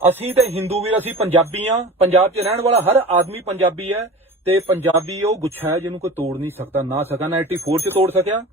ਅਸੀਂ ਤੇ ਹਿੰਦੂ ਵੀਰ, ਅਸੀਂ ਪੰਜਾਬੀ ਆ। ਪੰਜਾਬ 'ਚ ਰਹਿਣ ਵਾਲਾ ਹਰ ਆਦਮੀ ਪੰਜਾਬੀ ਹੈ, ਤੇ ਪੰਜਾਬੀ ਉਹ ਗੁੱਛਾ ਹੈ ਜਿਹਨੂੰ ਕੋਈ ਤੋੜ ਨਹੀਂ ਸਕਦਾ। ਨਾ 84 'ਚ ਤੋੜ ਸਕਿਆ,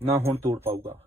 ਨਾ ਹੁਣ ਤੋੜ ਪਾਊਗਾ।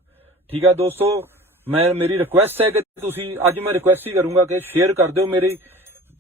ਠੀਕ ਹੈ ਦੋਸਤੋ, ਮੇਰੀ ਰਿਕੁਐਸਟ ਹੈ ਕਿ ਤੁਸੀਂ, ਅੱਜ ਮੈਂ ਰਿਕੁਐਸਟ ਹੀ ਕਰੂੰਗਾ ਕਿ ਸ਼ੇਅਰ ਕਰ ਦਿਓ। ਮੇਰੀ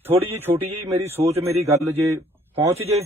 ਥੋੜੀ ਜਿਹੀ ਛੋਟੀ ਜਿਹੀ ਮੇਰੀ ਸੋਚ, ਮੇਰੀ ਗੱਲ ਜੇ ਪਹੁੰਚ ਜੇ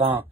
ਤਾਂ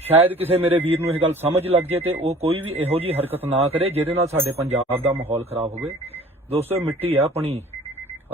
ਸ਼ਾਇਦ ਕਿਸੇ ਮੇਰੇ ਵੀਰ ਨੂੰ ਇਹ ਗੱਲ ਸਮਝ ਲੱਗ ਜੇ ਤੇ ਉਹ ਕੋਈ ਵੀ ਇਹੋ ਜਿਹੀ ਹਰਕਤ ਨਾ ਕਰੇ ਜਿਹਦੇ ਨਾਲ ਸਾਡੇ ਪੰਜਾਬ ਦਾ ਮਾਹੌਲ ਖਰਾਬ ਹੋਵੇ। ਦੋਸਤੋ, ਇਹ ਮਿੱਟੀ ਆ ਆਪਣੀ,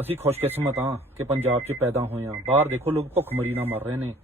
ਅਸੀਂ ਖੁਸ਼ਕਿਸਮਤ ਹਾਂ ਕਿ ਪੰਜਾਬ 'ਚ ਪੈਦਾ ਹੋਏ ਹਾਂ। ਬਾਹਰ ਦੇਖੋ ਲੋਕ ਭੁੱਖਮਰੀ ਨਾਲ ਮਰ ਰਹੇ ਨੇ,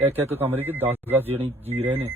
ਇੱਕ ਕਮਰੇ 'ਚ 10-10 ਜਣੇ ਜੀ ਰਹੇ ਨੇ।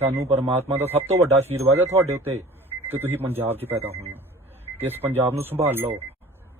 ਸਾਨੂੰ ਪਰਮਾਤਮਾ ਦਾ ਸਭ ਤੋਂ ਵੱਡਾ ਆਸ਼ੀਰਵਾਦ ਹੈ ਤੁਹਾਡੇ ਉੱਤੇ ਕਿ ਤੁਸੀਂ ਪੰਜਾਬ 'ਚ ਪੈਦਾ ਹੋਏ ਹੋ। ਤੇ ਇਸ ਪੰਜਾਬ ਨੂੰ ਸੰਭਾਲ ਲਓ,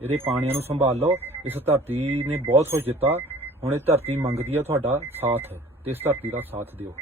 ਇਹਦੇ ਪਾਣੀਆਂ ਨੂੰ ਸੰਭਾਲ ਲਓ। ਇਸ ਧਰਤੀ ਨੇ ਬਹੁਤ ਕੁਝ ਦਿੱਤਾ, ਹੁਣ ਇਹ ਧਰਤੀ ਮੰਗਦੀ ਹੈ ਤੁਹਾਡਾ ਸਾਥ, ਤੇ ਇਸ ਧਰਤੀ ਦਾ ਸਾਥ ਦਿਓ।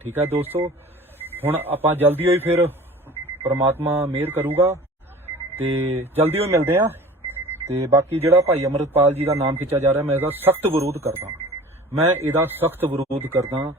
ਠੀਕ ਹੈ ਦੋਸਤੋ, ਹੁਣ ਆਪਾਂ ਜਲਦੀ ਹੋਈ ਫਿਰ ਪਰਮਾਤਮਾ ਮਿਹਰ ਕਰੂਗਾ ਤੇ ਜਲਦੀ ਹੋਈ ਮਿਲਦੇ ਆ। ਤੇ ਬਾਕੀ ਜਿਹੜਾ ਭਾਈ ਅਮਰਤਪਾਲ ਜੀ ਦਾ ਨਾਮ ਖਿੱਚਿਆ ਜਾ ਰਿਹਾ, ਮੈਂ ਇਹਦਾ ਸਖਤ ਵਿਰੋਧ ਕਰਦਾ। ਮੈਂ ਇਹਦਾ ਸਖਤ ਵਿਰੋਧ ਕਰਦਾ।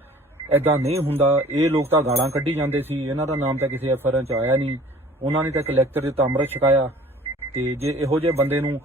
ਐਦਾਂ ਨਹੀਂ ਹੁੰਦਾ। ਇਹ ਲੋਕ ਤਾਂ ਗਾਲਾਂ ਕੱਢੀ ਜਾਂਦੇ ਸੀ, ਇਹਨਾਂ ਦਾ ਨਾਮ ਤਾਂ ਕਿਸੇ ਐਫਆਰ 'ਚ ਆਇਆ ਨਹੀਂ। ਉਹਨਾਂ ਨੇ ਤਾਂ ਇੱਕ ਲੈਕਚਰ ਦਿੱਤਾ, ਅੰਮ੍ਰਿਤ ਛਕਾਇਆ। ਤੇ ਜੇ ਇਹੋ ਜਿਹੇ ਬੰਦੇ ਨੂੰ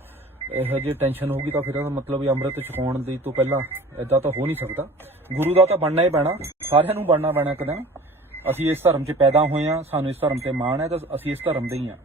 ਇਹੋ ਜਿਹੀ ਟੈਨਸ਼ਨ ਹੋਊਗੀ ਤਾਂ ਫਿਰ ਇਹਦਾ ਮਤਲਬ ਅੰਮ੍ਰਿਤ ਛਕਾਉਣ ਦੀ ਤੋਂ ਪਹਿਲਾਂ ਐਦਾਂ ਤਾਂ ਹੋ ਨਹੀਂ ਸਕਦਾ। ਗੁਰੂ ਦਾ ਤਾਂ ਬਣਨਾ ਹੀ ਪੈਣਾ, ਸਾਰਿਆਂ ਨੂੰ ਬਣਨਾ ਪੈਣਾ ਇੱਕ ਦਿਨ। ਅਸੀਂ ਇਸ ਧਰਮ 'ਚ ਪੈਦਾ ਹੋਏ ਹਾਂ, ਸਾਨੂੰ ਇਸ ਧਰਮ ਤੇ ਮਾਣ ਹੈ, ਤਾਂ ਅਸੀਂ ਇਸ ਧਰਮ ਦੇ ਹੀ ਹਾਂ।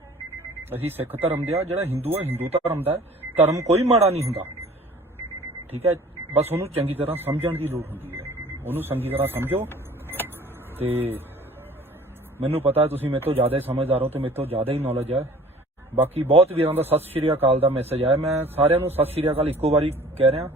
ਅਸੀਂ ਸਿੱਖ ਧਰਮ ਦੇ ਆ। ਜਿਹੜਾ ਹਿੰਦੂ ਹੈ, ਹਿੰਦੂ ਧਰਮ ਦਾ। ਧਰਮ ਕੋਈ ਮਾੜਾ ਨਹੀਂ ਹੁੰਦਾ। ਠੀਕ ਹੈ, ਬਸ ਉਹਨੂੰ ਚੰਗੀ ਤਰ੍ਹਾਂ ਸਮਝਣ ਦੀ ਲੋੜ ਹੁੰਦੀ ਹੈ। ਉਹਨੂੰ ਚੰਗੀ ਤਰ੍ਹਾਂ ਸਮਝੋ। ਤੇ ਮੈਨੂੰ ਪਤਾ ਤੁਸੀਂ ਮੇਰੇ ਤੋਂ ਜ਼ਿਆਦਾ ਸਮਝਦਾਰ ਹੋ ਤੇ ਮੇਰੇ ਤੋਂ ਜ਼ਿਆਦਾ ਹੀ ਨੌਲੇਜ ਹੈ। ਬਾਕੀ ਬਹੁਤ ਵੀਰਾਂ ਦਾ ਸਤਿ ਸ਼੍ਰੀ ਅਕਾਲ ਦਾ ਮੈਸੇਜ ਆਇਆ। ਮੈਂ ਸਾਰਿਆਂ ਨੂੰ ਸਤਿ ਸ਼੍ਰੀ ਅਕਾਲ ਇੱਕੋ ਵਾਰੀ ਕਹਿ ਰਿਹਾ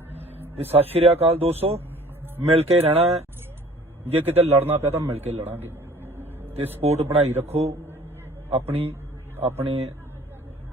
ਤੇ ਸਤਿ ਸ਼੍ਰੀ ਅਕਾਲ ਦੋਸਤੋ। ਮਿਲ ਕੇ ਰਹਿਣਾ ਹੈ, ਜੇ ਕਿਤੇ ਲੜਨਾ ਪਿਆ ਤਾਂ ਮਿਲ ਕੇ ਲੜਾਂਗੇ। ਤੇ ਸਪੋਰਟ ਬਣਾਈ ਰੱਖੋ ਆਪਣੀ। ਆਪਣੇ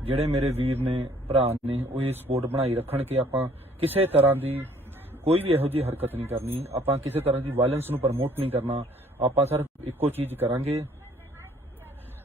ਜਿਹੜੇ ਮੇਰੇ ਵੀਰ ਨੇ, ਭਰਾ ਨੇ, ਉਹ ਇਹ ਸਪੋਰਟ ਬਣਾਈ ਰੱਖਣ ਕਿ ਆਪਾਂ ਕਿਸੇ ਤਰ੍ਹਾਂ ਦੀ ਕੋਈ ਵੀ ਇਹੋ ਜਿਹੀ ਹਰਕਤ ਨਹੀਂ ਕਰਨੀ। ਆਪਾਂ ਕਿਸੇ ਤਰ੍ਹਾਂ ਦੀ ਵਾਇਲੈਂਸ ਨੂੰ ਪ੍ਰਮੋਟ ਨਹੀਂ ਕਰਨਾ। ਆਪਾਂ ਸਿਰਫ ਇੱਕੋ ਚੀਜ਼ ਕਰਾਂਗੇ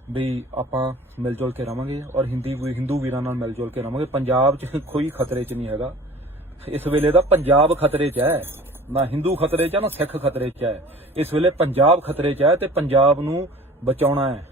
ਵੀ ਆਪਾਂ ਮਿਲ ਜੁਲ ਕੇ ਰਵਾਂਗੇ ਔਰ ਹਿੰਦੂ ਵੀਰਾਂ ਨਾਲ ਮਿਲ ਜੁਲ ਕੇ ਰਵਾਂਗੇ। ਪੰਜਾਬ 'ਚ ਕੋਈ ਖਤਰੇ 'ਚ ਨਹੀਂ ਹੈਗਾ। ਇਸ ਵੇਲੇ ਦਾ ਪੰਜਾਬ ਖਤਰੇ 'ਚ ਹੈ, ਨਾ ਹਿੰਦੂ ਖਤਰੇ 'ਚ ਹੈ, ਨਾ ਸਿੱਖ ਖਤਰੇ 'ਚ ਹੈ। ਇਸ ਵੇਲੇ ਪੰਜਾਬ ਖਤਰੇ 'ਚ ਹੈ ਤੇ ਪੰਜਾਬ ਨੂੰ ਬਚਾਉਣਾ ਹੈ।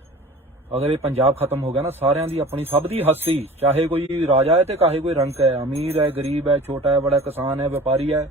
ਅਗਰ ਇਹ ਪੰਜਾਬ ਖਤਮ ਹੋ ਗਿਆ ਨਾ, ਸਾਰਿਆਂ ਦੀ ਆਪਣੀ ਸਭ ਦੀ ਹੱਸੀ, ਚਾਹੇ ਕੋਈ ਰਾਜਾ ਹੈ ਤੇ ਚਾਹੇ ਕੋਈ ਰੰਕ ਹੈ, ਅਮੀਰ ਹੈ, ਗਰੀਬ ਹੈ, ਛੋਟਾ ਹੈ, ਬੜਾ, ਕਿਸਾਨ ਹੈ, ਵਪਾਰੀ ਹੈ,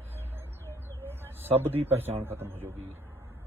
ਸਭ ਦੀ ਪਹਿਚਾਣ ਖਤਮ ਹੋ ਜਾਊਗੀ।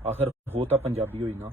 ਆਖਰ ਹੋ ਤਾਂ ਪੰਜਾਬੀ ਹੋਈ ਨਾ।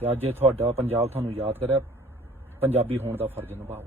ਤੇ ਅੱਜ ਇਹ ਤੁਹਾਡਾ ਪੰਜਾਬ ਤੁਹਾਨੂੰ ਯਾਦ ਕਰਿਆ, ਪੰਜਾਬੀ ਹੋਣ ਦਾ ਫਰਜ਼ ਨਿਭਾਓ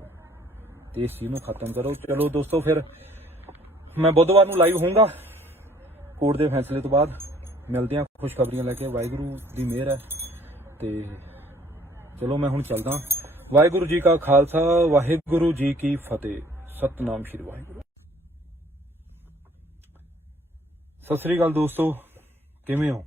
ਤੇ ਇਸ ਚੀਜ਼ ਨੂੰ ਖਤਮ ਕਰੋ। ਚਲੋ ਦੋਸਤੋ, ਫਿਰ ਮੈਂ ਬੁੱਧਵਾਰ ਨੂੰ ਲਾਈਵ ਹੋਊਂਗਾ ਕੋਰਟ ਦੇ ਫੈਸਲੇ ਤੋਂ ਬਾਅਦ। ਮਿਲਦੇ ਹਾਂ ਖੁਸ਼ਖਬਰੀਆਂ ਲੈ ਕੇ। ਵਾਹਿਗੁਰੂ ਦੀ ਮਿਹਰ ਹੈ ਤੇ ਚਲੋ ਮੈਂ ਹੁਣ ਚੱਲਦਾ। ਵਾਹਿਗੁਰੂ ਜੀ ਕਾ ਖਾਲਸਾ, ਵਾਹਿਗੁਰੂ ਜੀ ਕੀ ਫਤਿਹ। ਸਤਨਾਮ ਸ਼੍ਰੀ ਵਾਹਿਗੁਰੂ। ਸਤਿ ਸ੍ਰੀ ਅਕਾਲ ਦੋਸਤੋ, ਕਿਵੇਂ ਹੋ?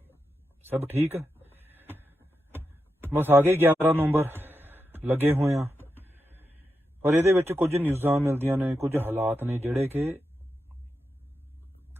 ਸਭ ਠੀਕ? ਬਸ ਆ ਗਏ 11 ਨਵੰਬਰ, ਲੱਗੇ ਹੋਏ ਆ। ਪਰ ਇਹਦੇ ਵਿੱਚ ਕੁਝ ਨਿਊਜ਼ਾਂ ਮਿਲਦੀਆਂ ਨੇ, ਕੁਝ ਹਾਲਾਤ ਨੇ ਜਿਹੜੇ ਕਿ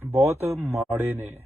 ਬਹੁਤ ਮਾੜੇ ਨੇ।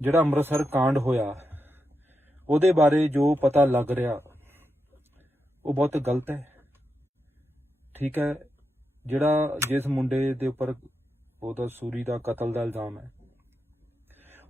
ਜਿਹੜਾ ਅੰਮ੍ਰਿਤਸਰ ਕਾਂਡ ਹੋਇਆ, ਉਹਦੇ ਬਾਰੇ ਜੋ ਪਤਾ ਲੱਗ ਰਿਹਾ ਉਹ ਬਹੁਤ ਗਲਤ ਹੈ। ਠੀਕ ਹੈ, ਜਿਹੜਾ ਜਿਸ ਮੁੰਡੇ ਦੇ ਉੱਪਰ ਉਹਦਾ ਸੂਰੀ ਦਾ ਕਤਲ ਦਾ ਇਲਜ਼ਾਮ ਹੈ,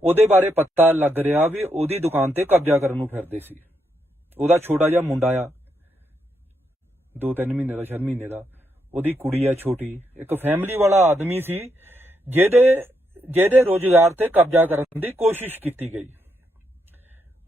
ਉਹਦੇ ਬਾਰੇ ਪਤਾ ਲੱਗ ਰਿਹਾ ਵੀ ਉਹਦੀ ਦੁਕਾਨ ਤੇ ਕਬਜ਼ਾ ਕਰਨ ਨੂੰ ਫਿਰਦੇ ਸੀ। ਉਹਦਾ ਛੋਟਾ ਜਿਹਾ ਮੁੰਡਾ ਆ, 2-3 ਮਹੀਨੇ ਦਾ, ਸ਼ਾਇਦ ਮਹੀਨੇ ਦਾ। ਉਹਦੀ ਕੁੜੀ ਆ ਛੋਟੀ। ਇੱਕ ਫੈਮਿਲੀ ਵਾਲਾ ਆਦਮੀ ਸੀ ਜਿਹਦੇ ਰੋਜ਼ਗਾਰ ਤੇ ਕਬਜ਼ਾ ਕਰਨ ਦੀ ਕੋਸ਼ਿਸ਼ ਕੀਤੀ ਗਈ।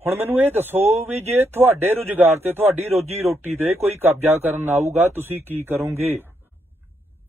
ਹੁਣ ਮੈਨੂੰ ਇਹ ਦੱਸੋ ਵੀ ਜੇ ਤੁਹਾਡੇ ਰੁਜ਼ਗਾਰ ਤੇ, ਤੁਹਾਡੀ ਰੋਜੀ ਰੋਟੀ ਤੇ ਕੋਈ ਕਬਜ਼ਾ ਕਰਨ ਆਊਗਾ, ਤੁਸੀਂ ਕੀ ਕਰੋਗੇ?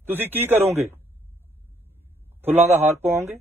ਤੁਸੀਂ ਕੀ ਕਰੋਗੇ? ਫੁੱਲਾਂ ਦਾ ਹਾਰ ਪਾਓਗੇ?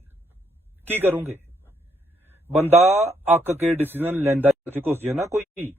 ਕੀ ਕਰੋਗੇ? ਬੰਦਾ ਅੱਕ ਕੇ ਡਿਸੀਜਨ ਲੈਂਦਾ, ਘੁਸ ਜੇ ਨਾ ਕੋਈ,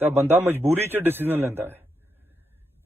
ਤਾਂ ਬੰਦਾ ਮਜਬੂਰੀ 'ਚ ਡਿਸੀਜਨ ਲੈਂਦਾ ਹੈ।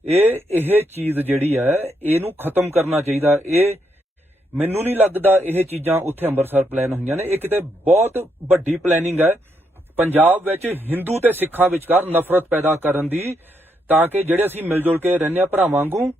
ਇਹ ਚੀਜ਼ ਜਿਹੜੀ ਹੈ, ਇਹਨੂੰ ਖਤਮ ਕਰਨਾ ਚਾਹੀਦਾ। ਇਹ ਮੈਨੂੰ ਨਹੀਂ ਲੱਗਦਾ ਇਹ ਚੀਜ਼ਾਂ ਉੱਥੇ ਅੰਮ੍ਰਿਤਸਰ ਪਲਾਨ ਹੋਈਆਂ ਨੇ। ਇਹ ਕਿਤੇ ਬਹੁਤ ਵੱਡੀ ਪਲੈਨਿੰਗ ਹੈ ਪੰਜਾਬ ਵਿੱਚ ਹਿੰਦੂ ਤੇ ਸਿੱਖਾਂ ਵਿਚਕਾਰ ਨਫ਼ਰਤ ਪੈਦਾ ਕਰਨ ਦੀ ਤਾਂ ਕਿ ਜਿਹੜੇ ਅਸੀਂ ਮਿਲ ਜੁਲ ਕੇ ਰਹਿੰਦੇ ਆ ਭਰਾਵਾਂ ਵਾਂਗੂ।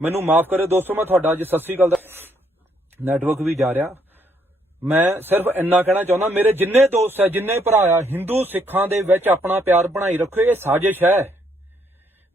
ਮੈਨੂੰ ਮਾਫ ਕਰਿਓ ਦੋਸਤੋ, ਮੈਂ ਤੁਹਾਡਾ ਅੱਜ ਸਤਿ ਸ੍ਰੀ ਅਕਾਲ ਦਾ ਨੈਟਵਰਕ ਵੀ ਜਾ ਰਿਹਾ। ਮੈਂ ਸਿਰਫ ਇੰਨਾ ਕਹਿਣਾ ਚਾਹੁੰਦਾ, ਮੇਰੇ ਜਿੰਨੇ ਦੋਸਤ ਹੈ, ਜਿੰਨੇ ਭਰਾ ਆ, ਹਿੰਦੂ ਸਿੱਖਾਂ ਦੇ ਵਿੱਚ ਆਪਣਾ ਪਿਆਰ ਬਣਾਈ ਰੱਖੋ। ਇਹ ਸਾਜ਼ਿਸ਼ ਹੈ,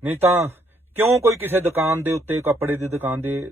ਨਹੀਂ ਤਾਂ ਕਿਉਂ ਕੋਈ ਕਿਸੇ ਦੁਕਾਨ ਦੇ ਉੱਤੇ, ਕੱਪੜੇ ਦੀ ਦੁਕਾਨ ਦੇ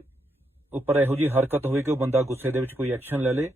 ਉੱਪਰ ਇਹੋ ਜਿਹੀ ਹਰਕਤ ਹੋਈ ਕਿ ਉਹ ਬੰਦਾ ਗੁੱਸੇ ਦੇ ਵਿੱਚ ਕੋਈ ਐਕਸ਼ਨ ਲੈ ਲੇ।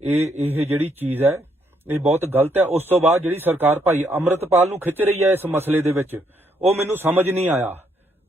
ਇਹ ਜਿਹੜੀ ਚੀਜ਼ ਹੈ ਇਹ ਬਹੁਤ ਗਲਤ ਹੈ। ਉਸ ਤੋਂ ਬਾਅਦ ਜਿਹੜੀ ਸਰਕਾਰ ਭਾਈ ਅੰਮ੍ਰਿਤਪਾਲ ਨੂੰ ਖਿੱਚ ਰਹੀ ਹੈ ਇਸ ਮਸਲੇ ਦੇ ਵਿੱਚ, ਉਹ ਮੈਨੂੰ ਸਮਝ ਨਹੀਂ ਆਇਆ।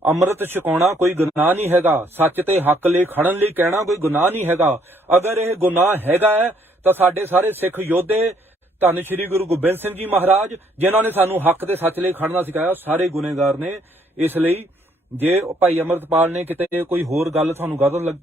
ਅੰਮ੍ਰਿਤ ਛਕਾਉਣਾ ਕੋਈ ਗੁਨਾਹ ਨਹੀਂ ਹੈਗਾ, ਸੱਚ ਤੇ ਹੱਕ ਲਈ ਖੜਨ ਲਈ ਕਹਿਣਾ ਕੋਈ ਗੁਨਾਹ ਨਹੀਂ ਹੈਗਾ। ਅਗਰ ਇਹ ਗੁਨਾਹ ਹੈਗਾ ਹੈ ਤਾਂ ਸਾਡੇ ਸਾਰੇ ਸਿੱਖ ਯੋਧੇ, ਧੰਨ ਸ਼੍ਰੀ ਗੁਰੂ ਗੋਬਿੰਦ ਸਿੰਘ ਜੀ ਮਹਾਰਾਜ, ਜਿਨ੍ਹਾਂ ਨੇ ਸਾਨੂੰ ਹੱਕ ਤੇ ਸੱਚ ਲਈ ਖੜਨਾ ਸਿਖਾਇਆ, ਸਾਰੇ ਗੁਨੇਗਾਰ ਨੇ। ਇਸ ਲਈ ਜੇ ਭਾਈ ਅੰਮ੍ਰਿਤਪਾਲ ਨੇ ਕਿਤੇ ਕੋਈ ਹੋਰ ਗੱਲ ਤੁਹਾਨੂੰ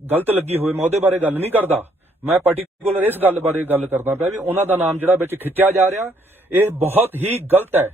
ਗਲਤ ਲੱਗੀ ਹੋਵੇ, ਮੈਂ ਉਹਦੇ ਬਾਰੇ ਗੱਲ ਨਹੀਂ ਕਰਦਾ। ਮੈਂ ਪਾਰਟਿਕੂਲਰ ਇਸ ਗੱਲ ਬਾਰੇ ਗੱਲ ਕਰਦਾ ਪਿਆ ਵੀ ਉਹਨਾਂ ਦਾ ਨਾਮ ਜਿਹੜਾ ਵਿੱਚ ਖਿੱਚਿਆ ਜਾ ਰਿਹਾ, ਇਹ ਬਹੁਤ ਹੀ ਗਲਤ ਹੈ।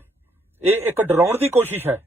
ਇਹ ਇੱਕ ਡਰਾਉਣ ਦੀ ਕੋਸ਼ਿਸ਼ ਹੈ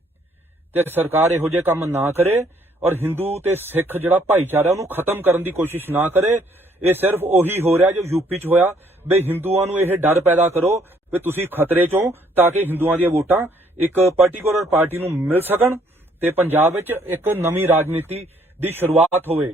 ਤੇ ਸਰਕਾਰ ਇਹੋ ਜਿਹੇ ਕੰਮ ਨਾ ਕਰੇ ਔਰ ਹਿੰਦੂ ਤੇ ਸਿੱਖ ਜਿਹੜਾ ਭਾਈਚਾਰਾ ਉਹਨੂੰ ਖਤਮ ਕਰਨ ਦੀ ਕੋਸ਼ਿਸ਼ ਨਾ ਕਰੇ। ਇਹ ਸਿਰਫ ਉਹੀ ਹੋ ਰਿਹਾ ਜੋ ਯੂਪੀ 'ਚ ਹੋਇਆ, ਬਈ ਹਿੰਦੂਆਂ ਨੂੰ ਇਹ ਡਰ ਪੈਦਾ ਕਰੋ ਵੀ ਤੁਸੀਂ ਖਤਰੇ 'ਚੋਂ, ਤਾਂ ਕਿ ਹਿੰਦੂਆਂ ਦੀਆਂ ਵੋਟਾਂ ਇੱਕ ਪਾਰਟਿਕੂਲਰ ਪਾਰਟੀ ਨੂੰ ਮਿਲ ਸਕਣ ਤੇ ਪੰਜਾਬ ਵਿੱਚ ਇੱਕ ਨਵੀਂ ਰਾਜਨੀਤੀ ਦੀ ਸ਼ੁਰੂਆਤ ਹੋਵੇ।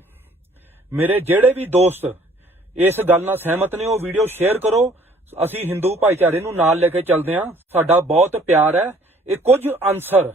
ਮੇਰੇ ਜਿਹੜੇ ਵੀ ਦੋਸਤ ਇਸ ਗੱਲ ਨਾਲ ਸਹਿਮਤ ਨੇ ਉਹ ਵੀਡੀਓ ਸ਼ੇਅਰ ਕਰੋ। ਅਸੀਂ ਹਿੰਦੂ ਭਾਈਚਾਰੇ ਨੂੰ ਨਾਲ ਲੈ ਕੇ ਚੱਲਦੇ ਹਾਂ, ਸਾਡਾ ਬਹੁਤ ਪਿਆਰ ਹੈ। ਇਹ ਕੁਝ ਅਨਸਰ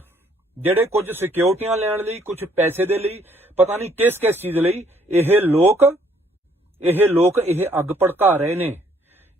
ਜਿਹੜੇ ਕੁਝ ਸਿਕਿਉਰਟੀਆਂ ਲੈਣ ਲਈ, ਕੁਝ ਪੈਸੇ ਦੇ ਲਈ, ਪਤਾ ਨਹੀਂ ਕਿਸ ਚੀਜ਼ ਲਈ ਇਹ ਲੋਕ ਇਹ ਅੱਗ ਭੜਕਾ ਰਹੇ ਨੇ।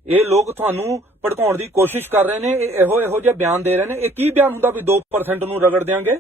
ਇਹ ਲੋਕ ਤੁਹਾਨੂੰ ਭੜਕਾਉਣ ਦੀ ਕੋਸ਼ਿਸ਼ ਕਰ ਰਹੇ ਨੇ। ਇਹ ਇਹੋ ਜਿਹੇ ਬਿਆਨ ਦੇ ਰਹੇ ਨੇ। ਇਹ ਕੀ ਬਿਆਨ ਹੁੰਦਾ ਵੀ 2% ਨੂੰ ਰਗੜ ਦਿਆਂਗੇ?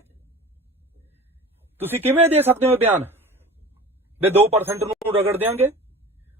ਤੁਸੀਂ ਕਿਵੇਂ ਦੇ ਸਕਦੇ ਹੋ ਬਿਆਨ ਵੀ 2% ਨੂੰ ਰਗੜ ਦਿਆਂਗੇ?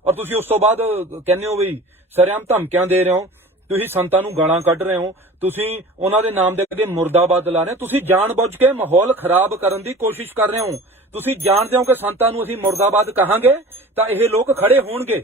ਔਰ ਤੁਸੀਂ ਉਸ ਤੋਂ ਬਾਅਦ ਕਹਿੰਦੇ ਹੋ ਵੀ ਸਰੇਆਮ ਧਮਕੀਆਂ ਦੇ ਰਹੇ ਹੋ, ਤੁਸੀਂ ਸੰਤਾਂ ਨੂੰ ਗਾਲਾਂ ਕੱਢ ਰਹੇ ਹੋ, ਤੁਸੀਂ ਉਹਨਾਂ ਦੇ ਨਾਮ ਦੇ ਅੱਗੇ ਮੁਰਦਾਬਾਦ ਲਾ ਰਹੇ ਹੋ। ਤੁਸੀਂ ਜਾਣਬੁੱਝ ਕੇ ਮਾਹੌਲ ਖਰਾਬ ਕਰਨ ਦੀ ਕੋਸ਼ਿਸ਼ ਕਰ ਰਹੇ ਹੋ। ਤੁਸੀਂ ਜਾਣਦੇ ਹੋ ਕਿ ਸੰਤਾਂ ਨੂੰ ਅਸੀਂ ਮੁਰਦਾਬਾਦ ਕਹਾਂਗੇ ਤਾਂ ਇਹ ਲੋਕ ਖੜੇ ਹੋਣਗੇ।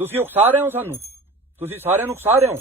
ਤੁਸੀਂ ਉਕਸਾ ਰਹੇ ਹੋ ਸਾਨੂੰ, ਤੁਸੀਂ ਸਾਰਿਆਂ ਨੂੰ ਉਕਸਾ ਰਹੇ ਹੋ।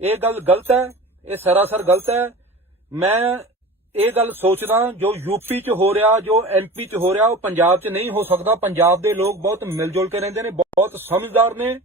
ਇਹ ਗੱਲ ਗਲਤ ਹੈ, ਇਹ ਸਰਾਸਰ ਗਲਤ ਹੈ। ਮੈਂ ਇਹ ਗੱਲ ਸੋਚਦਾ ਜੋ ਯੂਪੀ 'ਚ ਹੋ ਰਿਹਾ, ਜੋ ਐਮਪੀ 'ਚ ਹੋ ਰਿਹਾ, ਉਹ ਪੰਜਾਬ 'ਚ ਨਹੀਂ ਹੋ ਸਕਦਾ। ਪੰਜਾਬ ਦੇ ਲੋਕ ਬਹੁਤ ਮਿਲ ਜੁਲ ਕੇ ਰਹਿੰਦੇ ਨੇ, ਬਹੁਤ ਸਮਝਦਾਰ ਨੇ,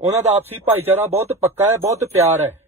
ਉਹਨਾਂ ਦਾ ਆਪਸੀ ਭਾਈਚਾਰਾ ਬਹੁਤ ਪੱਕਾ ਹੈ, ਬਹੁਤ ਪਿਆਰ ਹੈ।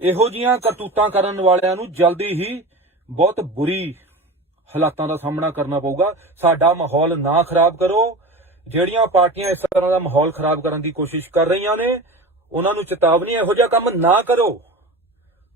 ਇਹੋ ਜੀਆਂ ਕਰਤੂਤਾਂ ਕਰਨ ਵਾਲਿਆਂ ਨੂੰ ਜਲਦੀ ਹੀ ਬਹੁਤ ਬੁਰੀ ਹਾਲਾਤਾਂ ਦਾ ਸਾਹਮਣਾ ਕਰਨਾ ਪਊਗਾ। ਸਾਡਾ ਮਾਹੌਲ ਨਾ ਖਰਾਬ ਕਰੋ। ਜਿਹੜੀਆਂ ਪਾਰਟੀਆਂ ਇਸ ਤਰ੍ਹਾਂ ਦਾ ਮਾਹੌਲ ਖਰਾਬ ਕਰਨ ਦੀ ਕੋਸ਼ਿਸ਼ ਕਰ ਰਹੀਆਂ ਨੇ, ਉਹਨਾਂ ਨੂੰ ਚੇਤਾਵਨੀ, ਇਹੋ ਜਿਹਾ ਕੰਮ ਨਾ ਕਰੋ।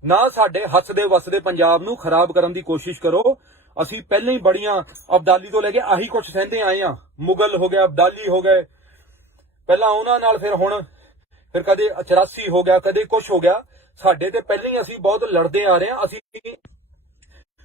ਨਾ ਸਾਡੇ ਹੱਸਦੇ ਵਸਦੇ ਪੰਜਾਬ ਨੂੰ ਖਰਾਬ ਕਰਨ ਦੀ ਕੋਸ਼ਿਸ਼ ਕਰੋ। ਅਸੀਂ ਪਹਿਲਾਂ ਹੀ ਬੜੀਆਂ ਅਬਦਾਲੀ ਤੋਂ ਲੈ ਕੇ ਆਹੀ ਕੁਝ ਸਹਿੰਦੇ ਆਏ ਆ। ਮੁਗਲ ਹੋ ਗਿਆ, ਅਬਦਾਲੀ ਹੋ ਗਏ, ਪਹਿਲਾਂ ਉਹਨਾਂ ਨਾਲ, ਫਿਰ ਕਦੇ 84 ਹੋ ਗਿਆ, ਕਦੇ ਕੁਝ ਹੋ ਗਿਆ। ਸਾਡੇ ਤੇ ਪਹਿਲਾਂ ਹੀ ਅਸੀਂ ਬਹੁਤ ਲੜਦੇ ਆ ਰਹੇ ਹਾਂ।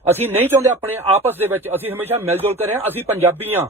ਅਸੀਂ ਨਹੀਂ ਚਾਹੁੰਦੇ ਆਪਣੇ ਆਪਸ ਦੇ ਵਿੱਚ, ਅਸੀਂ ਹਮੇਸ਼ਾ ਮਿਲ ਜੁਲ ਕੇ ਰਹੇ ਹਾਂ। ਅਸੀਂ ਪੰਜਾਬੀ ਹਾਂ,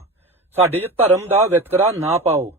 ਸਾਡੇ 'ਚ ਧਰਮ ਦਾ ਵਿਤਕਰਾ ਨਾ ਪਾਓ।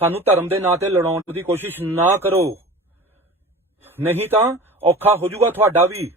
ਸਾਨੂੰ ਧਰਮ ਦੇ ਨਾਂ ਤੇ ਲੜਾਉਣ ਦੀ ਕੋਸ਼ਿਸ਼ ਨਾ ਕਰੋ, ਨਹੀਂ ਤਾਂ ਔਖਾ ਹੋ ਜਾਊਗਾ ਤੁਹਾਡਾ ਵੀ।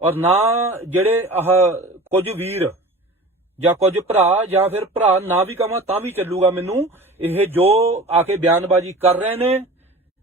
ਔਰ ਨਾ ਜਿਹੜੇ ਕੁਝ ਵੀਰ ਜਾਂ ਕੁਝ ਭਰਾ, ਜਾਂ ਫਿਰ ਭਰਾ ਨਾ ਵੀ ਕਵਾਂ ਤਾਂ ਵੀ ਚੱਲੂਗਾ ਮੈਨੂੰ, ਇਹ ਜੋ ਆ ਕੇ ਬਿਆਨਬਾਜ਼ੀ ਕਰ ਰਹੇ ਨੇ,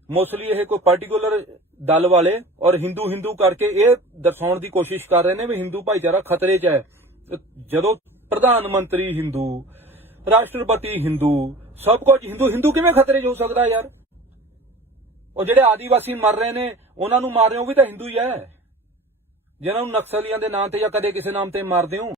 ਮੋਸਟਲੀ ਇਹ ਕੋਈ ਪਾਰਟਿਕੂਲਰ ਦਲ ਵਾਲੇ ਔਰ ਹਿੰਦੂ ਕਰਕੇ ਇਹ ਦਰਸਾਉਣ ਦੀ ਕੋਸ਼ਿਸ਼ ਕਰ ਰਹੇ ਨੇ ਵੀ ਹਿੰਦੂ ਭਾਈਚਾਰਾ ਖਤਰੇ 'ਚ ਹੈ। ਜਦੋਂ ਪ੍ਰਧਾਨ ਮੰਤਰੀ ਹਿੰਦੂ, ਰਾਸ਼ਟਰਪਤੀ ਹਿੰਦੂ, ਸਭ ਕੁਝ ਹਿੰਦੂ ਕਿਵੇਂ ਖਤਰੇ 'ਚ ਹੋ ਸਕਦਾ ਯਾਰ? ਉਹ ਜਿਹੜੇ ਆਦੀਵਾਸੀ ਮਰ ਰਹੇ ਨੇ, ਉਹਨਾਂ ਨੂੰ ਮਾਰ ਰਹੇ ਹੋ ਵੀ ਤਾਂ ਹਿੰਦੂ ਹੀ ਹੈ, ਜਿਹਨਾਂ ਨੂੰ ਨਕਸਲੀਆਂ ਦੇ ਨਾਂ ਤੇ ਜਾਂ ਕਦੇ ਕਿਸੇ ਨਾਮ ਤੇ ਮਾਰਦੇ ਹੋ।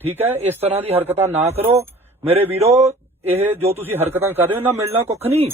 ਠੀਕ ਹੈ, ਇਸ ਤਰ੍ਹਾਂ ਦੀ ਹਰਕਤਾਂ ਨਾ ਕਰੋ ਮੇਰੇ ਵੀਰੋ। ਇਹ ਜੋ ਤੁਸੀਂ ਹਰਕਤਾਂ ਕਰ ਰਹੇ ਹੋ ਨਾ, ਮਿਲਣਾ ਕੁੱਖ ਨਹੀਂ।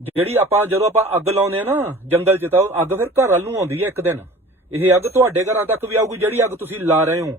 ਜਦੋਂ ਆਪਾਂ ਅੱਗ ਲਾਉਂਦੇ ਆ ਨਾ ਜੰਗਲ 'ਚ, ਤਾਂ ਅੱਗ ਫਿਰ ਘਰ ਵੱਲ ਨੂੰ ਆਉਂਦੀ ਹੈ ਇੱਕ ਦਿਨ। ਇਹ ਅੱਗ ਤੁਹਾਡੇ ਘਰਾਂ ਤੱਕ ਵੀ ਆਊਗੀ। ਜਿਹੜੀ ਅੱਗ ਤੁਸੀਂ ਲਾ ਰਹੇ ਹੋ,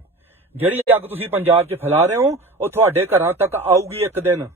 ਜਿਹੜੀ ਅੱਗ ਤੁਸੀਂ ਪੰਜਾਬ 'ਚ ਫੈਲਾ ਰਹੇ ਹੋ, ਉਹ ਤੁਹਾਡੇ ਘਰਾਂ ਤੱਕ ਆਊਗੀ ਇੱਕ ਦਿਨ।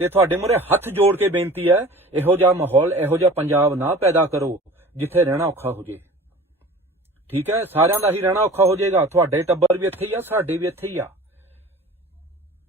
ਤੇ ਤੁਹਾਡੇ ਮੂਹਰੇ ਹੱਥ ਜੋੜ ਕੇ ਬੇਨਤੀ ਹੈ, ਇਹੋ ਜਿਹਾ ਮਾਹੌਲ, ਇਹੋ ਜਿਹਾ ਪੰਜਾਬ ਨਾ ਪੈਦਾ ਕਰੋ ਜਿੱਥੇ ਰਹਿਣਾ ਔਖਾ ਹੋ ਜੇ। ਠੀਕ ਹੈ, ਸਾਰਿਆਂ ਦਾ ਹੀ ਰਹਿਣਾ ਔਖਾ ਹੋ ਜਾਏਗਾ। ਤੁਹਾਡੇ ਟੱਬਰ ਵੀ ਇੱਥੇ ਹੀ ਆ, ਸਾਡੇ ਵੀ ਇੱਥੇ ਹੀ ਆ।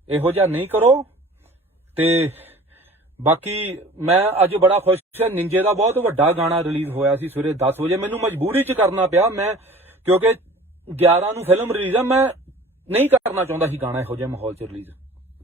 ਇਹੋ ਜਿਹਾ ਨਹੀਂ ਕਰੋ। ਤੇ ਬਾਕੀ ਮੈਂ ਅੱਜ ਬੜਾ ਖੁਸ਼ ਹਾਂ, ਨਿੰਜੇ ਦਾ ਬਹੁਤ ਵੱਡਾ ਗਾਣਾ ਰਿਲੀਜ਼ ਹੋਇਆ ਸੀ ਸਵੇਰੇ 10 ਵਜੇ। ਮੈਨੂੰ ਮਜਬੂਰੀ 'ਚ ਕਰਨਾ ਪਿਆ, ਕਿਉਂਕਿ 11 ਨੂੰ ਫਿਲਮ ਰਿਲੀਜ਼ ਆ। ਮੈਂ ਨਹੀਂ ਕਰਨਾ ਚਾਹੁੰਦਾ ਸੀ ਗਾਣਾ ਇਹੋ ਜਿਹੇ ਮਾਹੌਲ 'ਚ ਰਿਲੀਜ਼,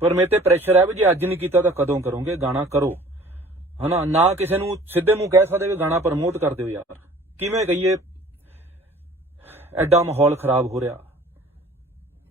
ਪਰ ਮੇਰੇ ਤੇ ਪ੍ਰੈਸ਼ਰ ਹੈ ਵੀ ਜੇ ਅੱਜ ਨਹੀਂ ਕੀਤਾ ਤਾਂ ਕਦੋਂ ਕਰੋਗੇ? ਗਾਣਾ ਕਰੋ, ਹਨਾ। ਨਾ ਕਿਸੇ ਨੂੰ ਸਿੱਧੇ ਮੂੰਹ ਕਹਿ ਸਕਦੇ ਵੀ ਗਾਣਾ ਪ੍ਰਮੋਟ ਕਰ ਦਿਓ ਯਾਰ, ਕਿਵੇਂ ਕਹੀਏ? ਐਡਾ ਮਾਹੌਲ ਖਰਾਬ ਹੋ ਰਿਹਾ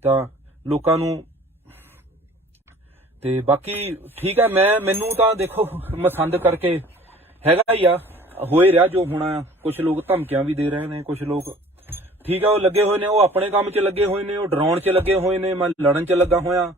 ਤਾਂ ਲੋਕਾਂ ਨੂੰ। ਤੇ ਬਾਕੀ ਠੀਕ ਹੈ, ਮੈਨੂੰ ਤਾਂ ਦੇਖੋ ਪਸੰਦ ਕਰਕੇ ਹੈਗਾ ਹੀ ਆ। ਹੋ ਹੀ ਰਿਹਾ ਜੋ ਹੋਣਾ। ਕੁਝ ਲੋਕ ਧਮਕੀਆਂ ਵੀ ਦੇ ਰਹੇ ਨੇ, ਕੁਝ ਲੋਕ ਠੀਕ ਹੈ ਉਹ ਲੱਗੇ ਹੋਏ ਨੇ, ਉਹ ਆਪਣੇ ਕੰਮ 'ਚ ਲੱਗੇ ਹੋਏ ਨੇ, ਉਹ ਡਰਾਉਣ 'ਚ ਲੱਗੇ ਹੋਏ ਨੇ, ਮੈਂ ਲੜਨ 'ਚ ਲੱਗਾ ਹੋਇਆ,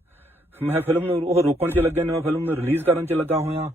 ਮੈਂ ਫਿਲਮ ਨੂੰ ਉਹ ਰੋਕਣ 'ਚ ਲੱਗੇ ਨੇ, ਮੈਂ ਫਿਲਮ ਨੂੰ ਰਿਲੀਜ਼ ਕਰਨ 'ਚ ਲੱਗਾ ਹੋਇਆ।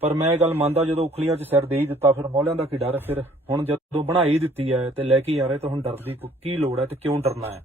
ਪਰ ਮੈਂ ਇਹ ਗੱਲ ਮੰਨਦਾ ਜਦੋਂ ਉਖਲੀਆਂ 'ਚ ਸਿਰ ਦੇ ਹੀ ਦਿੱਤਾ ਫਿਰ ਮੌਲਿਆਂ ਦਾ ਕੀ ਡਰ। ਫਿਰ ਹੁਣ ਜਦੋਂ ਬਣਾ ਹੀ ਦਿੱਤੀ ਹੈ ਤੇ ਲੈ ਕੇ ਆ ਰਹੇ ਤਾਂ ਹੁਣ ਡਰ ਦੀ ਕੀ ਲੋੜ ਹੈ ਤੇ ਕਿਉਂ ਡਰਨਾ ਹੈ।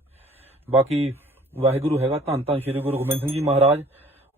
ਬਾਕੀ ਵਾਹਿਗੁਰੂ ਹੈਗਾ, ਧੰਨ ਧੰਨ ਸ਼੍ਰੀ ਗੁਰੂ ਗੋਬਿੰਦ ਸਿੰਘ ਜੀ ਮਹਾਰਾਜ,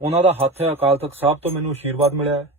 ਉਹਨਾਂ ਦਾ ਹੱਥ ਹੈ। ਅਕਾਲ ਤਖਤ ਸਾਹਿਬ ਤੋਂ ਮੈਨੂੰ ਆਸ਼ੀਰਵਾਦ ਮਿਲਿਆ ਹੈ।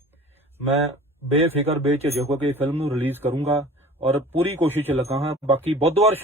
ਮੈਂ ਬੇਫਿਕਰ ਬੇਝਿਜਕ ਹੋ ਕੇ ਫਿਲਮ ਨੂੰ ਰਿਲੀਜ਼ ਕਰੂੰਗਾ ਔਰ ਪੂਰੀ ਕੋਸ਼ਿਸ਼ 'ਚ ਲੱਗਾ ਹਾਂ। ਬਾਕੀ ਬੁੱਧਵਾਰ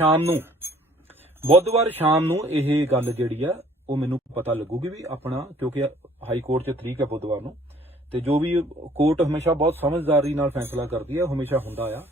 ਸ਼ਾਮ ਨੂੰ ਇਹ ਗੱਲ ਜਿਹੜੀ ਆ ਉਹ ਮੈਨੂੰ ਪਤਾ ਲੱਗੂਗੀ ਵੀ ਆਪਣਾ, ਕਿਉਂਕਿ ਹਾਈ ਕੋਰਟ 'ਚ ਤਰੀਕ ਹੈ ਬੁੱਧਵਾਰ ਨੂੰ, ਤੇ ਜੋ ਵੀ ਕੋਰਟ ਹਮੇਸ਼ਾ ਬਹੁਤ ਸਮਝਦਾਰੀ ਨਾਲ ਫੈਸਲਾ ਕਰਦੀ ਹੈ, ਹਮੇਸ਼ਾ ਹੁੰਦਾ ਆ।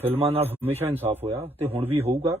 ਫਿਲਮਾਂ ਨਾਲ ਹਮੇਸ਼ਾ ਇਨਸਾਫ ਹੋਇਆ ਤੇ ਹੁਣ ਵੀ ਹੋਊਗਾ,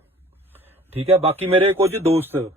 ਠੀਕ ਹੈ। ਬਾਕੀ ਮੇਰੇ ਕੁਝ ਦੋਸਤ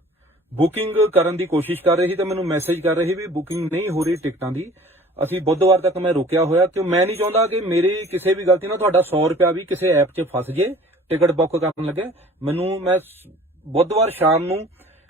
ਬੁਕਿੰਗ ਕਰਨ ਦੀ ਕੋਸ਼ਿਸ਼ ਕਰ ਰਹੇ ਸੀ ਤੇ ਮੈਨੂੰ ਮੈਸੇਜ ਕਰ ਰਹੇ ਸੀ ਵੀ ਬੁਕਿੰਗ ਨਹੀਂ ਹੋ ਰਹੀ ਟਿਕਟਾਂ ਦੀ। ਅਸੀਂ ਬੁੱਧਵਾਰ ਤੱਕ ਮੈਂ ਰੋਕਿਆ ਹੋਇਆ ਕਿਉਂ ਮੈਂ ਨਹੀਂ ਚਾਹੁੰਦਾ ਕਿ ਮੇਰੀ ਕਿਸੇ ਵੀ ਗਲਤੀ ਨਾਲ ਤੁਹਾਡਾ 100 ਰੁਪਇਆ ਵੀ ਕਿਸੇ ਐਪ 'ਚ ਫਸ ਜੇ ਟਿਕਟ ਬੁੱਕ ਕਰਨ ਲੱਗੇ। ਮੈਂ ਬੁੱਧਵਾਰ ਸ਼ਾਮ ਨੂੰ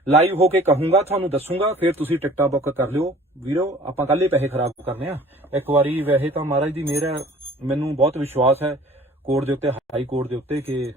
ਲਾਈਵ ਹੋ ਕੇ ਕਹੂੰਗਾ, ਤੁਹਾਨੂੰ ਦੱਸੂਗਾ, ਫਿਰ ਤੁਸੀਂ ਟਿਕਟਾਂ ਬੁੱਕ ਕਰ ਲਿਓ ਵੀਰੋ। ਆਪਾਂ ਕੱਲ ਹੀ ਪੈਸੇ ਖਰਾਬ ਕਰਨੇ ਆ ਇੱਕ ਵਾਰੀ। ਵੈਸੇ ਤਾਂ ਮਹਾਰਾਜ ਦੀ ਮਿਹਰ ਹੈ, ਮੈਨੂੰ ਬਹੁਤ ਵਿਸ਼ਵਾਸ ਹੈ ਕੋਰਟ ਦੇ ਉੱਤੇ, ਹਾਈ ਕੋਰਟ ਦੇ ਉੱਤੇ, ਕਿ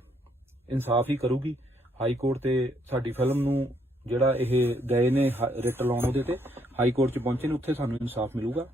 ਇਨਸਾਫ ਹੀ ਕਰੂਗੀ ਹਾਈ ਕੋਰਟ। ਤੇ ਸਾਡੀ ਫਿਲਮ ਨੂੰ ਜਿਹੜਾ ਇਹ ਗਏ ਨੇ ਰਿਟ ਲਾਉਣ ਉਹਦੇ ਤੇ ਹਾਈ ਕੋਰਟ 'ਚ ਪਹੁੰਚੇ ਨੇ, ਉੱਥੇ ਸਾਨੂੰ ਇਨਸਾਫ ਮਿਲੂਗਾ।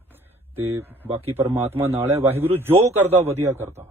ਤੇ ਬਾਕੀ ਪਰਮਾਤਮਾ ਨਾਲ ਹੈ, ਵਾਹਿਗੁਰੂ ਜੋ ਕਰਦਾ ਵਧੀਆ ਕਰਦਾ।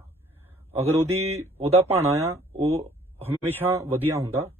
ਅਗਰ ਉਹਦਾ ਭਾਣਾ ਆ ਉਹ ਹਮੇਸ਼ਾ ਵਧੀਆ ਹੁੰਦਾ।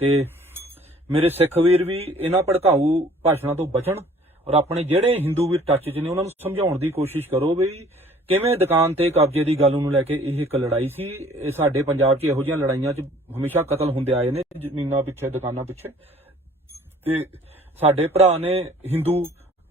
ਤੇ ਮੇਰੇ ਸਿੱਖ ਵੀਰ ਵੀ ਇਹਨਾਂ ਭੜਕਾਊ ਭਾਸ਼ਣਾਂ ਤੋਂ ਬਚਣ ਔਰ ਆਪਣੇ ਜਿਹੜੇ ਹਿੰਦੂ ਵੀਰ ਟੱਚ 'ਚ ਨੇ ਉਹਨਾਂ ਨੂੰ ਸਮਝਾਉਣ ਦੀ ਕੋਸ਼ਿਸ਼ ਕਰੋ ਵੀ ਕਿਵੇਂ ਦੁਕਾਨ ਤੇ ਕਬਜ਼ੇ ਦੀ ਗੱਲ ਨੂੰ ਲੈ ਕੇ ਇਹ ਇੱਕ ਲੜਾਈ ਸੀ। ਇਹ ਸਾਡੇ ਪੰਜਾਬ 'ਚ ਇਹੋ ਜਿਹੀਆਂ ਲੜਾਈਆਂ 'ਚ ਹਮੇਸ਼ਾ ਕਤਲ ਹੁੰਦੇ ਆਏ ਨੇ, ਜ਼ਮੀਨਾਂ ਪਿੱਛੇ, ਦੁਕਾਨਾਂ ਪਿੱਛੇ। ਤੇ ਸਾਡੇ ਭਰਾ ਨੇ ਹਿੰਦੂ,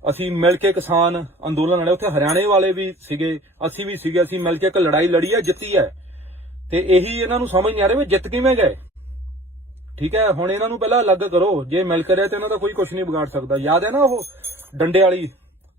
ਅਸੀਂ ਮਿਲ ਕੇ ਕਿਸਾਨ ਅੰਦੋਲਨ ਲੜੇ, ਉੱਥੇ ਹਰਿਆਣੇ ਵਾਲੇ ਵੀ ਸੀਗੇ, ਅਸੀਂ ਵੀ ਸੀਗੇ, ਅਸੀਂ ਮਿਲ ਕੇ ਇੱਕ ਲੜਾਈ ਲੜੀ ਹੈ, ਜਿੱਤੀ ਹੈ। ਤੇ ਇਹੀ ਇਹਨਾਂ ਨੂੰ ਸਮਝ ਨਹੀਂ ਆ ਰਿਹਾ ਵੀ ਜਿੱਤ ਕਿਵੇਂ ਗਏ, ਠੀਕ ਹੈ। ਹੁਣ ਇਹਨਾਂ ਨੂੰ ਪਹਿਲਾਂ ਅਲੱਗ ਕਰੋ, ਜੇ ਮਿਲ ਕੇ ਰਹੇ ਤੇ ਇਹਨਾਂ ਦਾ ਕੋਈ ਕੁਝ ਨਹੀਂ ਵਿਗਾੜ ਸਕਦਾ। ਯਾਦ ਹੈ ਨਾ ਉਹ ਡੰਡੇ ਵਾਲੀ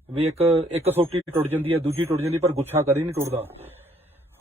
ਵੀ ਇੱਕ ਸੋਟੀ ਟੁੱਟ ਜਾਂਦੀ ਹੈ, ਦੂਜੀ ਟੁੱਟ ਜਾਂਦੀ, ਪਰ ਗੁੱਛਾ ਕਦੇ ਨਹੀਂ ਟੁੱਟਦਾ।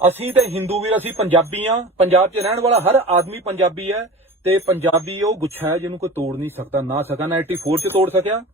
ਅਸੀਂ ਤੇ ਹਿੰਦੂ ਵੀਰ, ਅਸੀਂ ਪੰਜਾਬੀ ਆ, ਪੰਜਾਬ 'ਚ ਰਹਿਣ ਵਾਲਾ ਹਰ ਆਦਮੀ ਪੰਜਾਬੀ ਹੈ। ਤੇ ਪੰਜਾਬੀ ਉਹ ਗੁੱਛਾ ਹੈ ਜਿਹਨੂੰ ਕੋਈ ਤੋੜ ਨਹੀਂ ਸਕਦਾ, ਨਾ 84 'ਚ ਤੋੜ ਸਕਿਆ,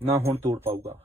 ਨਾ ਹੁਣ ਤੋੜ ਪਾਊਗਾ,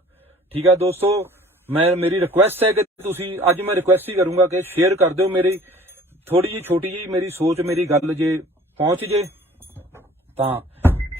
ਠੀਕ ਹੈ ਦੋਸਤੋ। ਮੇਰੀ ਰਿਕੁਐਸਟ ਹੈ ਕਿ ਤੁਸੀਂ, ਅੱਜ ਮੈਂ ਰਿਕੁਐਸਟ ਹੀ ਕਰੂੰਗਾ ਕਿ ਸ਼ੇਅਰ ਕਰ ਦਿਓ। ਮੇਰੀ ਥੋੜੀ ਜਿਹੀ ਛੋਟੀ ਜਿਹੀ ਮੇਰੀ ਸੋਚ, ਮੇਰੀ ਗੱਲ ਜੇ ਪਹੁੰਚ ਜੇ ਤਾਂ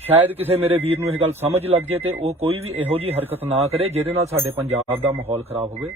ਸ਼ਾਇਦ ਕਿਸੇ ਮੇਰੇ ਵੀਰ ਨੂੰ ਇਹ ਗੱਲ ਸਮਝ ਲੱਗ ਜੇ ਤੇ ਉਹ ਕੋਈ ਵੀ ਇਹੋ ਜਿਹੀ ਹਰਕਤ ਨਾ ਕਰੇ ਜਿਹਦੇ ਨਾਲ ਸਾਡੇ ਪੰਜਾਬ ਦਾ ਮਾਹੌਲ ਖਰਾਬ ਹੋਵੇ।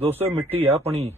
ਦੋਸਤੋ, ਮਿੱਟੀ ਆ ਆਪਣੀ,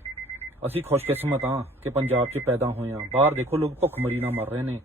ਅਸੀਂ ਖੁਸ਼ਕਿਸਮਤ ਹਾਂ ਕਿ ਪੰਜਾਬ 'ਚ ਪੈਦਾ ਹੋਏ ਹਾਂ। ਬਾਹਰ ਦੇਖੋ ਲੋਕ ਭੁੱਖਮਰੀ ਨਾਲ ਮਰ ਰਹੇ ਨੇ,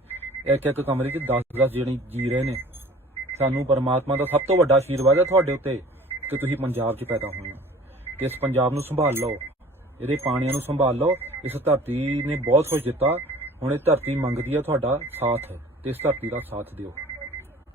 ਇੱਕ ਕਮਰੇ 'ਚ 10-10 ਜਣੇ ਜੀ ਰਹੇ ਨੇ। ਸਾਨੂੰ ਪਰਮਾਤਮਾ ਦਾ ਸਭ ਤੋਂ ਵੱਡਾ ਆਸ਼ੀਰਵਾਦ ਹੈ ਤੁਹਾਡੇ ਉੱਤੇ ਕਿ ਤੁਸੀਂ ਪੰਜਾਬ 'ਚ ਪੈਦਾ ਹੋਏ ਹੋ। ਤੇ ਇਸ ਪੰਜਾਬ ਨੂੰ ਸੰਭਾਲ ਲਓ, ਇਹਦੇ ਪਾਣੀਆਂ ਨੂੰ ਸੰਭਾਲ ਲਓ। ਇਸ ਧਰਤੀ ਨੇ ਬਹੁਤ ਕੁਝ ਦਿੱਤਾ, ਹੁਣ ਇਹ ਧਰਤੀ ਮੰਗਦੀ ਹੈ ਤੁਹਾਡਾ ਸਾਥ, ਤੇ ਇਸ ਧਰਤੀ ਦਾ ਸਾਥ ਦਿਓ,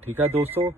ਠੀਕ ਹੈ ਦੋਸਤੋ।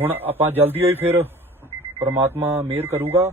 ਹੁਣ ਆਪਾਂ ਜਲਦੀ ਹੋਈ ਫਿਰ ਪਰਮਾਤਮਾ ਮਿਹਰ ਕਰੂਗਾ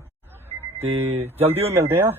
ਤੇ ਜਲਦੀ ਹੋਈ ਮਿਲਦੇ ਆ।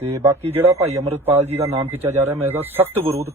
ਤੇ ਬਾਕੀ ਜਿਹੜਾ ਭਾਈ ਅਮਰਤਪਾਲ ਜੀ ਦਾ ਨਾਮ ਖਿੱਚਿਆ ਜਾ ਰਿਹਾ, ਮੈਂ ਇਹਦਾ ਸਖਤ ਵਿਰੋਧ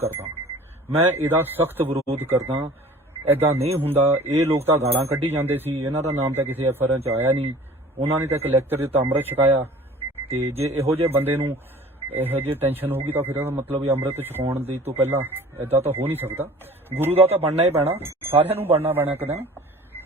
ਕਰਦਾ। ਐਦਾਂ ਨਹੀਂ ਹੁੰਦਾ। ਇਹ ਲੋਕ ਤਾਂ ਗਾਲਾਂ ਕੱਢੀ ਜਾਂਦੇ ਸੀ, ਇਹਨਾਂ ਦਾ ਨਾਮ ਤਾਂ ਕਿਸੇ ਐਫਆਰ 'ਚ ਆਇਆ ਨਹੀਂ। ਉਹਨਾਂ ਨੇ ਤਾਂ ਇੱਕ ਲੈਕਚਰ ਦਿੱਤਾ, ਅੰਮ੍ਰਿਤ ਛਕਾਇਆ। ਤੇ ਜੇ ਇਹੋ ਜਿਹੇ ਬੰਦੇ ਨੂੰ ਇਹੋ ਜਿਹੀ ਟੈਨਸ਼ਨ ਹੋਊਗੀ ਤਾਂ ਫਿਰ ਇਹਦਾ ਮਤਲਬ ਅੰਮ੍ਰਿਤ ਛਕਾਉਣ ਦੀ ਤੋਂ ਪਹਿਲਾਂ ਐਦਾਂ ਤਾਂ ਹੋ ਨਹੀਂ ਸਕਦਾ। ਗੁਰੂ ਦਾ ਤਾਂ ਬਣਨਾ ਹੀ ਪੈਣਾ, ਸਾਰਿਆਂ ਨੂੰ ਬਣਨਾ ਪੈਣਾ ਇੱਕ ਦਿਨ।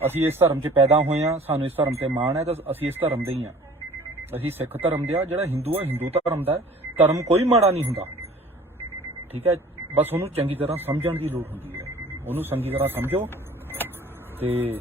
ਅਸੀਂ ਇਸ ਧਰਮ 'ਚ ਪੈਦਾ ਹੋਏ ਹਾਂ, ਸਾਨੂੰ ਇਸ ਧਰਮ ਤੇ ਮਾਣ ਹੈ, ਤਾਂ ਅਸੀਂ ਇਸ ਧਰਮ ਦੇ ਹੀ ਹਾਂ। ਅਸੀਂ ਸਿੱਖ ਧਰਮ ਦੇ ਆ, ਜਿਹੜਾ ਹਿੰਦੂ ਆ ਹਿੰਦੂ ਧਰਮ ਦਾ। ਧਰਮ ਕੋਈ ਮਾੜਾ ਨਹੀਂ ਹੁੰਦਾ, ਠੀਕ ਹੈ। ਬਸ ਉਹਨੂੰ ਚੰਗੀ ਤਰ੍ਹਾਂ ਸਮਝਣ ਦੀ ਲੋੜ ਹੁੰਦੀ ਹੈ, ਉਹਨੂੰ ਚੰਗੀ ਤਰ੍ਹਾਂ ਸਮਝੋ। ਤੇ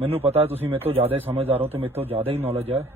ਮੈਨੂੰ ਪਤਾ ਤੁਸੀਂ ਮੇਰੇ ਤੋਂ ਜ਼ਿਆਦਾ ਹੀ ਸਮਝਦਾਰ ਹੋ ਤੇ ਮੇਰੇ ਤੋਂ ਜ਼ਿਆਦਾ ਹੀ ਨੌਲੇਜ ਹੈ।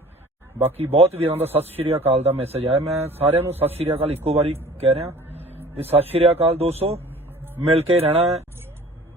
ਬਾਕੀ ਬਹੁਤ ਵੀਰਾਂ ਦਾ ਸਤਿ ਸ਼੍ਰੀ ਅਕਾਲ ਦਾ ਮੈਸੇਜ ਆਇਆ, ਮੈਂ ਸਾਰਿਆਂ ਨੂੰ ਸਤਿ ਸ਼੍ਰੀ ਅਕਾਲ ਇੱਕੋ ਵਾਰੀ ਕਹਿ ਰਿਹਾ ਤੇ ਸਤਿ ਸ਼੍ਰੀ ਅਕਾਲ ਦੋਸਤੋ। ਮਿਲ ਕੇ ਰਹਿਣਾ ਹੈ,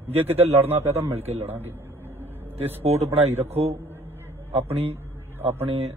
ਜੇ ਕਿਤੇ ਲੜਨਾ ਪਿਆ ਤਾਂ ਮਿਲ ਕੇ ਲੜਾਂਗੇ। ਤੇ ਸਪੋਰਟ ਬਣਾਈ ਰੱਖੋ ਆਪਣੀ, ਆਪਣੇ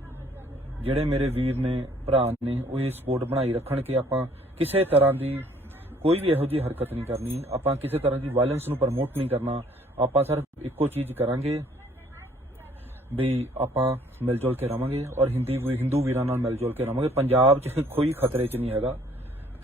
ਜਿਹੜੇ ਮੇਰੇ ਵੀਰ ਨੇ, ਭਰਾ ਨੇ, ਉਹ ਇਹ ਸਪੋਰਟ ਬਣਾਈ ਰੱਖਣ ਕਿ ਆਪਾਂ ਕਿਸੇ ਤਰ੍ਹਾਂ ਦੀ ਕੋਈ ਵੀ ਇਹੋ ਜਿਹੀ ਹਰਕਤ ਨਹੀਂ ਕਰਨੀ, ਆਪਾਂ ਕਿਸੇ ਤਰ੍ਹਾਂ ਦੀ ਵਾਇਲੈਂਸ ਨੂੰ ਪ੍ਰਮੋਟ ਨਹੀਂ ਕਰਨਾ। ਆਪਾਂ ਸਿਰਫ ਇੱਕੋ ਚੀਜ਼ ਕਰਾਂਗੇ ਵੀ ਆਪਾਂ ਮਿਲ ਜੁਲ ਕੇ ਰਵਾਂਗੇ ਔਰ ਹਿੰਦੂ ਵੀਰਾਂ ਨਾਲ ਮਿਲ ਜੁਲ ਕੇ ਰਵਾਂਗੇ। ਪੰਜਾਬ 'ਚ ਕੋਈ ਖਤਰੇ 'ਚ ਨਹੀਂ ਹੈਗਾ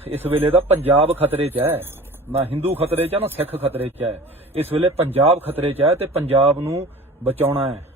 ਇਸ ਵੇਲੇ ਦਾ। ਪੰਜਾਬ ਖਤਰੇ 'ਚ ਹੈ, ਨਾ ਹਿੰਦੂ ਖਤਰੇ 'ਚ ਹੈ, ਨਾ ਸਿੱਖ ਖਤਰੇ 'ਚ ਹੈ। ਇਸ ਵੇਲੇ ਪੰਜਾਬ ਖਤਰੇ 'ਚ ਹੈ ਤੇ ਪੰਜਾਬ ਨੂੰ ਬਚਾਉਣਾ ਹੈ।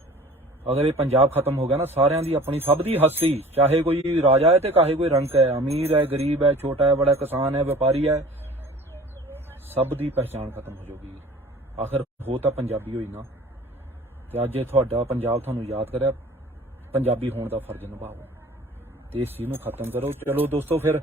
ਅਗਰ ਇਹ ਪੰਜਾਬ ਖਤਮ ਹੋ ਗਿਆ ਨਾ, ਸਾਰਿਆਂ ਦੀ ਆਪਣੀ ਸਭ ਦੀ ਹਸਤੀ, ਚਾਹੇ ਕੋਈ ਰਾਜਾ ਹੈ ਤੇ ਚਾਹੇ ਕੋਈ ਰੰਕ ਹੈ, ਅਮੀਰ ਹੈ, ਗਰੀਬ ਹੈ, ਛੋਟਾ ਹੈ, ਬੜਾ, ਕਿਸਾਨ ਹੈ, ਵਪਾਰੀ ਹੈ, ਸਭ ਦੀ ਪਹਿਚਾਣ ਖਤਮ ਹੋ ਜਾਊਗੀ। ਆਖਰ ਹੋ ਤਾਂ ਪੰਜਾਬੀ ਹੋਈ ਨਾ। ਤੇ ਅੱਜ ਇਹ ਤੁਹਾਡਾ ਪੰਜਾਬ ਤੁਹਾਨੂੰ ਯਾਦ ਕਰਿਆ, ਪੰਜਾਬੀ ਹੋਣ ਦਾ ਫਰਜ਼ ਨਿਭਾਓ। ਤੇ ਇਸ ਚੀਜ਼ ਨੂੰ ਖਤਮ ਕਰੋ। ਚਲੋ ਦੋਸਤੋ, ਫਿਰ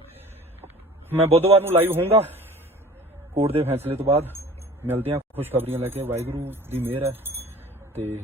ਮੈਂ ਬੁੱਧਵਾਰ ਨੂੰ ਲਾਈਵ ਹੋਊਂਗਾ ਕੋਰਟ ਦੇ ਫੈਸਲੇ ਤੋਂ ਬਾਅਦ। ਮਿਲਦੇ ਹਾਂ ਖੁਸ਼ਖਬਰੀਆਂ ਲੈ ਕੇ। ਵਾਹਿਗੁਰੂ ਦੀ ਮਿਹਰ ਹੈ ਤੇ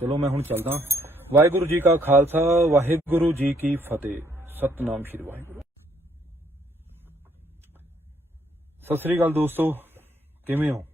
ਚਲੋ ਮੈਂ ਹੁਣ ਚੱਲਦਾ। ਵਾਹਿਗੁਰੂ ਜੀ ਕਾ ਖਾਲਸਾ, ਵਾਹਿਗੁਰੂ ਜੀ ਕੀ ਫਤਿਹ। ਸਤਨਾਮ ਸ਼੍ਰੀ ਵਾਹਿਗੁਰੂ। ਸਤਿ ਸ੍ਰੀ ਅਕਾਲ ਦੋਸਤੋ, ਕਿਵੇਂ ਹੋ?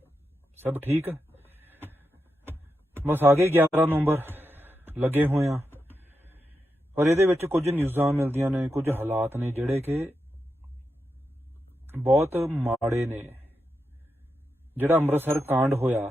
ਸਭ ਠੀਕ? ਬਸ ਆ ਗਏ 11 ਨਵੰਬਰ, ਲੱਗੇ ਹੋਏ ਆ। ਪਰ ਇਹਦੇ ਵਿੱਚ ਕੁਝ ਨਿਊਜ਼ਾਂ ਮਿਲਦੀਆਂ ਨੇ, ਕੁਝ ਹਾਲਾਤ ਨੇ ਜਿਹੜੇ ਕਿ ਬਹੁਤ ਮਾੜੇ ਨੇ। ਜਿਹੜਾ ਅੰਮ੍ਰਿਤਸਰ ਕਾਂਡ ਹੋਇਆ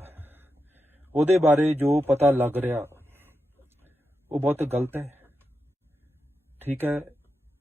ਉਹਦੇ ਬਾਰੇ ਜੋ ਪਤਾ ਲੱਗ ਰਿਹਾ ਉਹ ਬਹੁਤ ਗਲਤ ਹੈ। ਠੀਕ ਹੈ,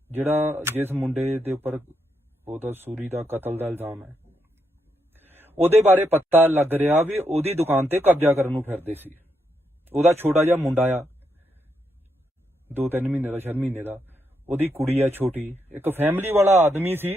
ਜਿਹੜਾ ਜਿਸ ਮੁੰਡੇ ਦੇ ਉੱਪਰ ਉਹਦਾ ਸੂਰੀ ਦਾ ਕਤਲ ਦਾ ਇਲਜ਼ਾਮ ਹੈ, ਉਹਦੇ ਬਾਰੇ ਪਤਾ ਲੱਗ ਰਿਹਾ ਵੀ ਉਹਦੀ ਦੁਕਾਨ ਤੇ ਕਬਜ਼ਾ ਕਰਨ ਨੂੰ ਫਿਰਦੇ ਸੀ। ਉਹਦਾ ਛੋਟਾ ਜਿਹਾ ਮੁੰਡਾ ਆ, 2-3 ਮਹੀਨੇ ਦਾ, ਸ਼ਾਇਦ ਮਹੀਨੇ ਦਾ। ਉਹਦੀ ਕੁੜੀ ਆ ਛੋਟੀ। ਇੱਕ ਫੈਮਿਲੀ ਵਾਲਾ ਆਦਮੀ ਸੀ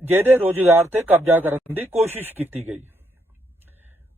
ਜਿਹਦੇ ਰੋਜ਼ਗਾਰ ਤੇ ਕਬਜ਼ਾ ਕਰਨ ਦੀ ਕੋਸ਼ਿਸ਼ ਕੀਤੀ ਗਈ।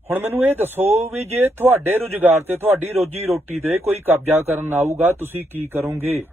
ਹੁਣ ਮੈਨੂੰ ਇਹ ਦੱਸੋ ਵੀ ਜੇ ਤੁਹਾਡੇ ਰੋਜ਼ਗਾਰ ਤੇ, ਤੁਹਾਡੀ ਰੋਜੀ ਰੋਟੀ ਤੇ ਕੋਈ ਕਬਜ਼ਾ ਕਰਨ ਆਊਗਾ, ਤੁਸੀਂ ਕੀ ਕਰੋਗੇ?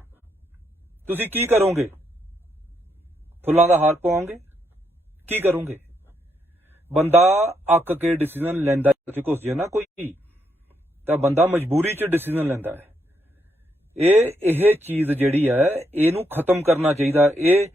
ਤੁਸੀਂ ਕੀ ਕਰੋਗੇ? ਫੁੱਲਾਂ ਦਾ ਹਾਰ ਪਵਾਓਗੇ? ਕੀ ਕਰੋਗੇ? ਬੰਦਾ ਅੱਕ ਕੇ ਡਿਸੀਜਨ ਲੈਂਦਾ, ਘੁਸ ਜੇ ਨਾ ਕੋਈ, ਤਾਂ ਬੰਦਾ ਮਜਬੂਰੀ 'ਚ ਡਿਸੀਜਨ ਲੈਂਦਾ ਹੈ। ਇਹ ਚੀਜ਼ ਜਿਹੜੀ ਹੈ ਇਹਨੂੰ ਖਤਮ ਕਰਨਾ ਚਾਹੀਦਾ। ਇਹ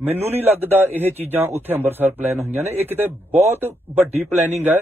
ਮੈਨੂੰ ਨਹੀਂ ਲੱਗਦਾ ਇਹ ਚੀਜ਼ਾਂ ਉੱਥੇ ਅੰਮ੍ਰਿਤਸਰ ਪਲਾਨ ਹੋਈਆਂ ਨੇ। ਇਹ ਕਿਤੇ ਬਹੁਤ ਵੱਡੀ ਪਲੈਨਿੰਗ ਹੈ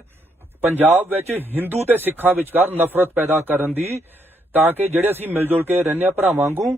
ਪੰਜਾਬ ਵਿੱਚ ਹਿੰਦੂ ਤੇ ਸਿੱਖਾਂ ਵਿਚਕਾਰ ਨਫ਼ਰਤ ਪੈਦਾ ਕਰਨ ਦੀ, ਤਾਂ ਕਿ ਜਿਹੜੇ ਅਸੀਂ ਮਿਲ ਜੁਲ ਕੇ ਰਹਿੰਦੇ ਆ ਭਰਾਵਾਂ ਵਾਂਗੂ।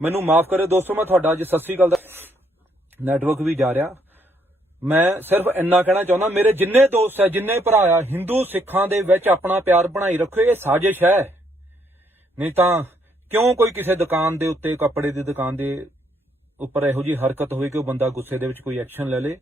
ਮੈਨੂੰ ਮਾਫ ਕਰਿਓ ਦੋਸਤੋ, ਮੈਂ ਤੁਹਾਡਾ ਅੱਜ ਸਤਿ ਸ੍ਰੀ ਅਕਾਲ ਦਾ ਨੈਟਵਰਕ ਵੀ ਜਾ ਰਿਹਾ। ਮੈਂ ਸਿਰਫ ਇੰਨਾ ਕਹਿਣਾ ਚਾਹੁੰਦਾ, ਮੇਰੇ ਜਿੰਨੇ ਦੋਸਤ ਹੈ, ਜਿੰਨੇ ਭਰਾ ਆ, ਹਿੰਦੂ ਸਿੱਖਾਂ ਦੇ ਵਿੱਚ ਆਪਣਾ ਪਿਆਰ ਬਣਾਈ ਰੱਖੋ। ਇਹ ਸਾਜ਼ਿਸ਼ ਹੈ। ਨਹੀਂ ਤਾਂ ਕਿਉਂ ਕੋਈ ਕਿਸੇ ਦੁਕਾਨ ਦੇ ਉੱਤੇ, ਕੱਪੜੇ ਦੀ ਦੁਕਾਨ ਦੇ ਉੱਪਰ ਇਹੋ ਜਿਹੀ ਹਰਕਤ ਹੋਈ ਕਿ ਉਹ ਬੰਦਾ ਗੁੱਸੇ ਦੇ ਵਿੱਚ ਕੋਈ ਐਕਸ਼ਨ ਲੈ ਲੇ।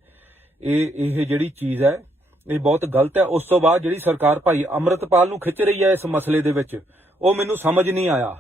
ਇਹ ਜਿਹੜੀ ਚੀਜ਼ ਹੈ ਇਹ ਬਹੁਤ ਗਲਤ ਹੈ। ਉਸ ਤੋਂ ਬਾਅਦ ਜਿਹੜੀ ਸਰਕਾਰ ਭਾਈ ਅੰਮ੍ਰਿਤਪਾਲ ਨੂੰ ਖਿੱਚ ਰਹੀ ਹੈ ਇਸ ਮਸਲੇ ਦੇ ਵਿੱਚ, ਉਹ ਮੈਨੂੰ ਸਮਝ ਨਹੀਂ ਆਇਆ।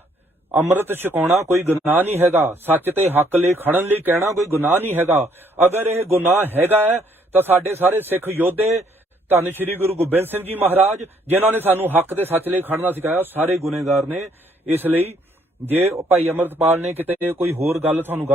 ਅੰਮ੍ਰਿਤ ਛਕਾਉਣਾ ਕੋਈ ਗੁਨਾਹ ਨਹੀਂ ਹੈਗਾ। ਸੱਚ ਤੇ ਹੱਕ ਲਈ ਖੜਨ ਲਈ ਕਹਿਣਾ ਕੋਈ ਗੁਨਾਹ ਨਹੀਂ ਹੈਗਾ। ਅਗਰ ਇਹ ਗੁਨਾਹ ਹੈਗਾ ਹੈ ਤਾਂ ਸਾਡੇ ਸਾਰੇ ਸਿੱਖ ਯੋਧੇ, ਧੰਨ ਸ਼੍ਰੀ ਗੁਰੂ ਗੋਬਿੰਦ ਸਿੰਘ ਜੀ ਮਹਾਰਾਜ, ਜਿਨ੍ਹਾਂ ਨੇ ਸਾਨੂੰ ਹੱਕ ਤੇ ਸੱਚ ਲਈ ਖੜਨਾ ਸਿਖਾਇਆ, ਸਾਰੇ ਗੁਨੇਗਾਰ ਨੇ। ਇਸ ਲਈ ਜੇ ਭਾਈ ਅੰਮ੍ਰਿਤਪਾਲ ਨੇ ਕਿਤੇ ਕੋਈ ਹੋਰ ਗੱਲ ਤੁਹਾਨੂੰ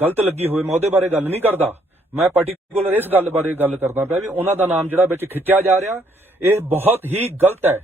ਗਲਤ ਲੱਗੀ ਹੋਵੇ, ਮੈਂ ਉਹਦੇ ਬਾਰੇ ਗੱਲ ਨਹੀਂ ਕਰਦਾ। ਮੈਂ ਪਾਰਟਿਕੂਲਰ ਇਸ ਗੱਲ ਬਾਰੇ ਗੱਲ ਕਰਦਾ ਪਿਆ ਵੀ ਉਹਨਾਂ ਦਾ ਨਾਮ ਜਿਹੜਾ ਵਿੱਚ ਖਿੱਚਿਆ ਜਾ ਰਿਹਾ, ਇਹ ਬਹੁਤ ਹੀ ਗਲਤ ਹੈ।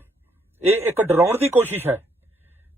ਇਹ ਇੱਕ ਡਰਾਉਣ ਦੀ ਕੋਸ਼ਿਸ਼ ਹੈ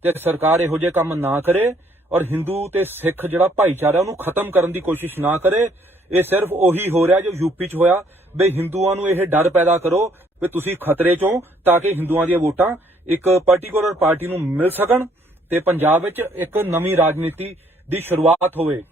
ਤੇ ਸਰਕਾਰ ਇਹੋ ਜਿਹੇ ਕੰਮ ਨਾ ਕਰੇ ਔਰ ਹਿੰਦੂ ਤੇ ਸਿੱਖ ਜਿਹੜਾ ਭਾਈਚਾਰਾ ਉਹਨੂੰ ਖਤਮ ਕਰਨ ਦੀ ਕੋਸ਼ਿਸ਼ ਨਾ ਕਰੇ। ਇਹ ਸਿਰਫ ਉਹੀ ਹੋ ਰਿਹਾ ਜੋ ਯੂਪੀ 'ਚ ਹੋਇਆ ਵੀ ਹਿੰਦੂਆਂ ਨੂੰ ਇਹ ਡਰ ਪੈਦਾ ਕਰੋ ਵੀ ਤੁਸੀਂ ਖਤਰੇ 'ਚੋਂ, ਤਾਂ ਕਿ ਹਿੰਦੂਆਂ ਦੀਆਂ ਵੋਟਾਂ ਇੱਕ ਪਾਰਟਿਕੂਲਰ ਪਾਰਟੀ ਨੂੰ ਮਿਲ ਸਕਣ ਤੇ ਪੰਜਾਬ ਵਿੱਚ ਇੱਕ ਨਵੀਂ ਰਾਜਨੀਤੀ ਦੀ ਸ਼ੁਰੂਆਤ ਹੋਵੇ।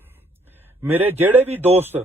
ਮੇਰੇ ਜਿਹੜੇ ਵੀ ਦੋਸਤ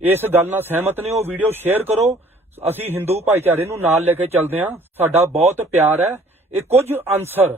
ਇਸ ਗੱਲ ਨਾਲ ਸਹਿਮਤ ਨੇ ਉਹ ਵੀਡੀਓ ਸ਼ੇਅਰ ਕਰੋ। ਅਸੀਂ ਹਿੰਦੂ ਭਾਈਚਾਰੇ ਨੂੰ ਨਾਲ ਲੈ ਕੇ ਚੱਲਦੇ ਹਾਂ। ਸਾਡਾ ਬਹੁਤ ਪਿਆਰ ਹੈ। ਇਹ ਕੁਝ ਅਨਸਰ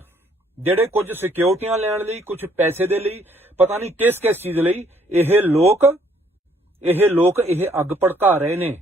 ਜਿਹੜੇ ਕੁਝ ਸਿਕਿਉਰਟੀਆਂ ਲੈਣ ਲਈ, ਕੁਝ ਪੈਸੇ ਦੇ ਲਈ, ਪਤਾ ਨਹੀਂ ਕਿਸ ਚੀਜ਼ ਲਈ ਇਹ ਲੋਕ ਇਹ ਅੱਗ ਭੜਕਾ ਰਹੇ ਨੇ।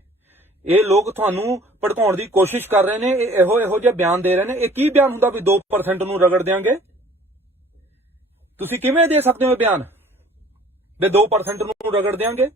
ਇਹ ਲੋਕ ਤੁਹਾਨੂੰ ਭੜਕਾਉਣ ਦੀ ਕੋਸ਼ਿਸ਼ ਕਰ ਰਹੇ ਨੇ। ਇਹ ਇਹੋ ਜਿਹੇ ਬਿਆਨ ਦੇ ਰਹੇ ਨੇ। ਇਹ ਕੀ ਬਿਆਨ ਹੁੰਦਾ ਵੀ 2% ਨੂੰ ਰਗੜ ਦਿਆਂਗੇ? ਤੁਸੀਂ ਕਿਵੇਂ ਦੇ ਸਕਦੇ ਹੋ ਬਿਆਨ ਵੀ 2% ਨੂੰ ਰਗੜ ਦਿਆਂਗੇ?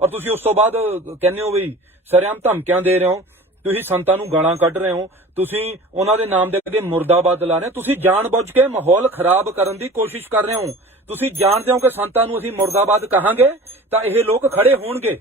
ਔਰ ਤੁਸੀਂ ਉਸ ਤੋਂ ਬਾਅਦ ਕਹਿੰਦੇ ਹੋ ਵੀ ਸਰੇਆਮ ਧਮਕੀਆਂ ਦੇ ਰਹੇ ਹੋ, ਤੁਸੀਂ ਸੰਤਾਂ ਨੂੰ ਗਾਲਾਂ ਕੱਢ ਰਹੇ ਹੋ, ਤੁਸੀਂ ਉਹਨਾਂ ਦੇ ਨਾਮ ਦੇ ਅੱਗੇ ਮੁਰਦਾਬਾਦ ਲਾ ਰਹੇ ਹੋ। ਤੁਸੀਂ ਜਾਣਬੁੱਝ ਕੇ ਮਾਹੌਲ ਖਰਾਬ ਕਰਨ ਦੀ ਕੋਸ਼ਿਸ਼ ਕਰ ਰਹੇ ਹੋ। ਤੁਸੀਂ ਜਾਣਦੇ ਹੋ ਕਿ ਸੰਤਾਂ ਨੂੰ ਅਸੀਂ ਮੁਰਦਾਬਾਦ ਕਹਾਂਗੇ ਤਾਂ ਇਹ ਲੋਕ ਖੜੇ ਹੋਣਗੇ।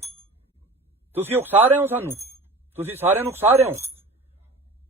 ਤੁਸੀਂ ਉਕਸਾ ਰਹੇ ਹੋ ਸਾਨੂੰ, ਤੁਸੀਂ ਸਾਰਿਆਂ ਨੂੰ ਉਕਸਾ ਰਹੇ ਹੋ।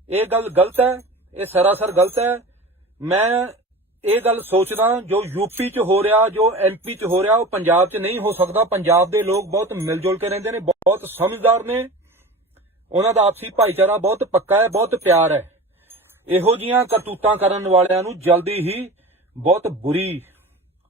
ਇਹ ਗੱਲ ਗਲਤ ਹੈ, ਇਹ ਸਰਾਸਰ ਗਲਤ ਹੈ। ਮੈਂ ਇਹ ਗੱਲ ਸੋਚਦਾ ਜੋ ਯੂਪੀ 'ਚ ਹੋ ਰਿਹਾ, ਜੋ ਐਮਪੀ 'ਚ ਹੋ ਰਿਹਾ, ਉਹ ਪੰਜਾਬ 'ਚ ਨਹੀਂ ਹੋ ਸਕਦਾ। ਪੰਜਾਬ ਦੇ ਲੋਕ ਬਹੁਤ ਮਿਲ ਜੁਲ ਕੇ ਰਹਿੰਦੇ ਨੇ, ਬਹੁਤ ਸਮਝਦਾਰ ਨੇ, ਉਹਨਾਂ ਦਾ ਆਪਸੀ ਭਾਈਚਾਰਾ ਬਹੁਤ ਪੱਕਾ ਹੈ, ਬਹੁਤ ਪਿਆਰ ਹੈ। ਇਹੋ ਜਿਹੀਆਂ ਕਰਤੂਤਾਂ ਕਰਨ ਵਾਲਿਆਂ ਨੂੰ ਜਲਦੀ ਹੀ ਬਹੁਤ ਬੁਰੀ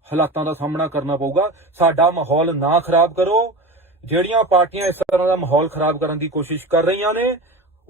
ਹਾਲਾਤਾਂ ਦਾ ਸਾਹਮਣਾ ਕਰਨਾ ਪਊਗਾ। ਸਾਡਾ ਮਾਹੌਲ ਨਾ ਖਰਾਬ ਕਰੋ। ਜਿਹੜੀਆਂ ਪਾਰਟੀਆਂ ਇਸ ਤਰ੍ਹਾਂ ਦਾ ਮਾਹੌਲ ਖਰਾਬ ਕਰਨ ਦੀ ਕੋਸ਼ਿਸ਼ ਕਰ ਰਹੀਆਂ ਨੇ,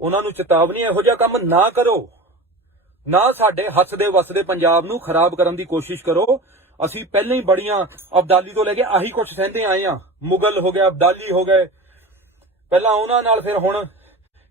ਉਹਨਾਂ ਨੂੰ ਚੇਤਾਵਨੀ, ਇਹੋ ਜਿਹਾ ਕੰਮ ਨਾ ਕਰੋ। ਨਾ ਸਾਡੇ ਹੱਸਦੇ ਵਸਦੇ ਪੰਜਾਬ ਨੂੰ ਖਰਾਬ ਕਰਨ ਦੀ ਕੋਸ਼ਿਸ਼ ਕਰੋ। ਅਸੀਂ ਪਹਿਲਾਂ ਹੀ ਬੜੀਆਂ ਅਬਦਾਲੀ ਤੋਂ ਲੈ ਕੇ ਆਹੀ ਕੁਝ ਸਹਿੰਦੇ ਆਏ ਆ। ਮੁਗਲ ਹੋ ਗਿਆ, ਅਬਦਾਲੀ ਹੋ ਗਏ, ਪਹਿਲਾਂ ਉਹਨਾਂ ਨਾਲ,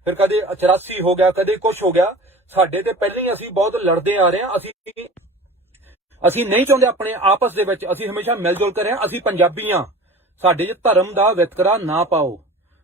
ਫਿਰ ਕਦੇ 84 ਹੋ ਗਿਆ, ਕਦੇ ਕੁਝ ਹੋ ਗਿਆ। ਸਾਡੇ ਤੇ ਪਹਿਲਾਂ ਹੀ ਅਸੀਂ ਬਹੁਤ ਲੜਦੇ ਆ ਰਹੇ ਹਾਂ। ਅਸੀਂ ਨਹੀਂ ਚਾਹੁੰਦੇ ਆਪਣੇ ਆਪਸ ਦੇ ਵਿੱਚ, ਅਸੀਂ ਹਮੇਸ਼ਾ ਮਿਲ ਜੁਲ ਕੇ ਰਹੇ ਹਾਂ। ਅਸੀਂ ਪੰਜਾਬੀ ਹਾਂ। ਸਾਡੇ 'ਚ ਧਰਮ ਦਾ ਵਿਤਕਰਾ ਨਾ ਪਾਓ।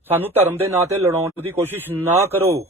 ਸਾਨੂੰ ਧਰਮ ਦੇ ਨਾਂ ਤੇ ਲੜਾਉਣ ਦੀ ਕੋਸ਼ਿਸ਼ ਨਾ ਕਰੋ,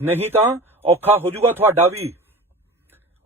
ਨਹੀਂ ਤਾਂ ਔਖਾ ਹੋ ਜਾਊਗਾ ਤੁਹਾਡਾ ਵੀ।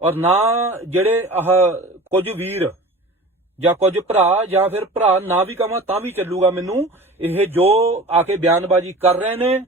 ਔਰ ਨਾ ਜਿਹੜੇ ਆਹ ਕੁਝ ਵੀਰ ਜਾਂ ਕੁਝ ਭਰਾ ਜਾਂ ਫਿਰ ਭਰਾ ਨਾ ਵੀ ਕਵਾਂ ਤਾਂ ਵੀ ਚੱਲੂਗਾ ਮੈਨੂੰ, ਇਹ ਜੋ ਆ ਕੇ ਬਿਆਨਬਾਜ਼ੀ ਕਰ ਰਹੇ ਨੇ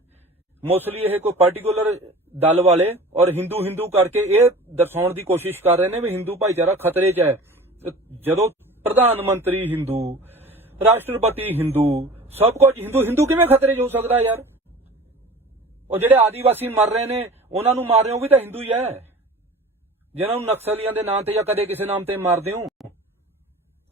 ਮੋਸਟਲੀ ਇਹ ਕੋਈ ਪਾਰਟਿਕੂਲਰ ਦਲ ਵਾਲੇ ਔਰ ਹਿੰਦੂ ਹਿੰਦੂ ਕਰਕੇ ਇਹ ਦਰਸਾਉਣ ਦੀ ਕੋਸ਼ਿਸ਼ ਕਰ ਰਹੇ ਨੇ ਵੀ ਹਿੰਦੂ ਭਾਈਚਾਰਾ ਖਤਰੇ 'ਚ ਹੈ। ਜਦੋਂ ਪ੍ਰਧਾਨ ਮੰਤਰੀ ਹਿੰਦੂ, ਰਾਸ਼ਟਰਪਤੀ ਹਿੰਦੂ, ਸਭ ਕੁਝ ਹਿੰਦੂ, ਹਿੰਦੂ ਕਿਵੇਂ ਖਤਰੇ 'ਚ ਹੋ ਸਕਦਾ ਯਾਰ? ਉਹ ਜਿਹੜੇ ਆਦੀਵਾਸੀ ਮਰ ਰਹੇ ਨੇ ਉਹਨਾਂ ਨੂੰ ਮਾਰ ਰਹੇ ਹੋ ਵੀ ਤਾਂ ਹਿੰਦੂ ਹੀ ਹੈ, ਜਿਨ੍ਹਾਂ ਨੂੰ ਨਕਸਲੀਆਂ ਦੇ ਨਾਂ ਤੇ ਜਾਂ ਕਦੇ ਕਿਸੇ ਨਾਮ ਤੇ ਮਾਰਦੇ ਹੋ।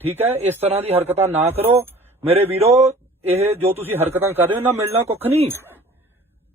ਠੀਕ ਹੈ, ਇਸ ਤਰ੍ਹਾਂ ਦੀ ਹਰਕਤਾਂ ਨਾ ਕਰੋ ਮੇਰੇ ਵੀਰੋ। ਇਹ ਜੋ ਤੁਸੀਂ ਹਰਕਤਾਂ ਕਰ ਰਹੇ ਹੋ ਨਾ ਮਿਲਣਾ ਕੁੱਖ ਨਹੀਂ।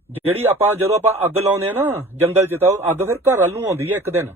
ਜਿਹੜੀ ਜਦੋਂ ਆਪਾਂ ਅੱਗ ਲਾਉਂਦੇ ਆ ਨਾ ਜੰਗਲ 'ਚ, ਤਾਂ ਅੱਗ ਫਿਰ ਘਰ ਵੱਲ ਨੂੰ ਆਉਂਦੀ ਹੈ ਇੱਕ ਦਿਨ।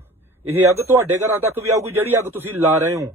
ਇਹ ਅੱਗ ਤੁਹਾਡੇ ਘਰਾਂ ਤੱਕ ਵੀ ਆਊਗੀ, ਜਿਹੜੀ ਅੱਗ ਤੁਸੀਂ ਲਾ ਰਹੇ ਹੋ,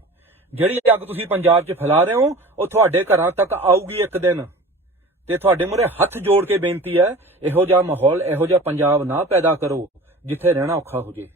ਜਿਹੜੀ ਅੱਗ ਤੁਸੀਂ ਪੰਜਾਬ 'ਚ ਫੈਲਾ ਰਹੇ ਹੋ, ਉਹ ਤੁਹਾਡੇ ਘਰਾਂ ਤੱਕ ਆਊਗੀ ਇੱਕ ਦਿਨ। ਤੇ ਤੁਹਾਡੇ ਮੂਹਰੇ ਹੱਥ ਜੋੜ ਕੇ ਬੇਨਤੀ ਹੈ, ਇਹੋ ਜਿਹਾ ਮਾਹੌਲ, ਇਹੋ ਜਿਹਾ ਪੰਜਾਬ ਨਾ ਪੈਦਾ ਕਰੋ ਜਿੱਥੇ ਰਹਿਣਾ ਔਖਾ ਹੋ ਜੇ।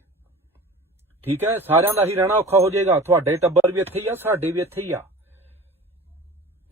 ਠੀਕ ਹੈ, ਸਾਰਿਆਂ ਦਾ ਹੀ ਰਹਿਣਾ ਔਖਾ ਹੋ ਜਾਏਗਾ। ਤੁਹਾਡੇ ਟੱਬਰ ਵੀ ਇੱਥੇ ਹੀ ਆ, ਸਾਡੇ ਵੀ ਇੱਥੇ ਹੀ ਆ।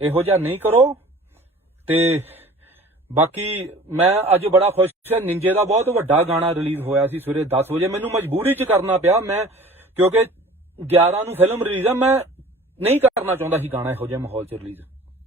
ਇਹੋ ਜਿਹਾ ਨਹੀਂ ਕਰੋ। ਤੇ ਬਾਕੀ ਮੈਂ ਅੱਜ ਬੜਾ ਖੁਸ਼ ਹਾਂ, ਨਿੰਜੇ ਦਾ ਬਹੁਤ ਵੱਡਾ ਗਾਣਾ ਰਿਲੀਜ਼ ਹੋਇਆ ਸੀ ਸਵੇਰੇ 10 ਵਜੇ। ਮੈਨੂੰ ਮਜਬੂਰੀ 'ਚ ਕਰਨਾ ਪਿਆ, ਮੈਂ ਕਿਉਂਕਿ 11 ਨੂੰ ਫਿਲਮ ਰਿਲੀਜ਼ ਆ, ਮੈਂ ਨਹੀਂ ਕਰਨਾ ਚਾਹੁੰਦਾ ਸੀ ਗਾਣਾ ਇਹੋ ਜਿਹੇ ਮਾਹੌਲ 'ਚ ਰਿਲੀਜ਼,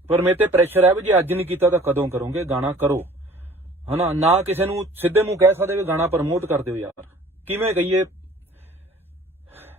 ਪਰ ਮੇਰੇ ਤੇ ਪ੍ਰੈਸ਼ਰ ਹੈ ਵੀ ਜੇ ਅੱਜ ਨਹੀਂ ਕੀਤਾ ਤਾਂ ਕਦੋਂ ਕਰੋਗੇ? ਗਾਣਾ ਕਰੋ, ਹਨਾ। ਨਾ ਕਿਸੇ ਨੂੰ ਸਿੱਧੇ ਮੂੰਹ ਕਹਿ ਸਕਦੇ ਵੀ ਗਾਣਾ ਪ੍ਰਮੋਟ ਕਰ ਦਿਓ ਯਾਰ, ਕਿਵੇਂ ਕਹੀਏ?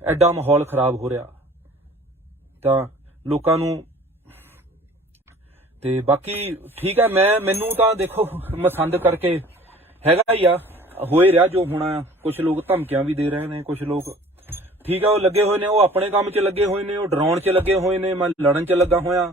ਐਡਾ ਮਾਹੌਲ ਖਰਾਬ ਹੋ ਰਿਹਾ ਤਾਂ ਲੋਕਾਂ ਨੂੰ। ਤੇ ਬਾਕੀ ਠੀਕ ਹੈ, ਮੈਨੂੰ ਤਾਂ ਦੇਖੋ ਮਸੰਦ ਕਰਕੇ ਹੈਗਾ ਹੀ ਆ, ਹੋਏ ਰਿਹਾ ਜੋ ਹੋਣਾ। ਕੁਝ ਲੋਕ ਧਮਕੀਆਂ ਵੀ ਦੇ ਰਹੇ ਨੇ, ਕੁਝ ਲੋਕ ਠੀਕ ਹੈ ਉਹ ਲੱਗੇ ਹੋਏ ਨੇ, ਉਹ ਆਪਣੇ ਕੰਮ 'ਚ ਲੱਗੇ ਹੋਏ ਨੇ, ਉਹ ਡਰਾਉਣ 'ਚ ਲੱਗੇ ਹੋਏ ਨੇ, ਮੈਂ ਲੜਨ 'ਚ ਲੱਗਾ ਹੋਇਆ,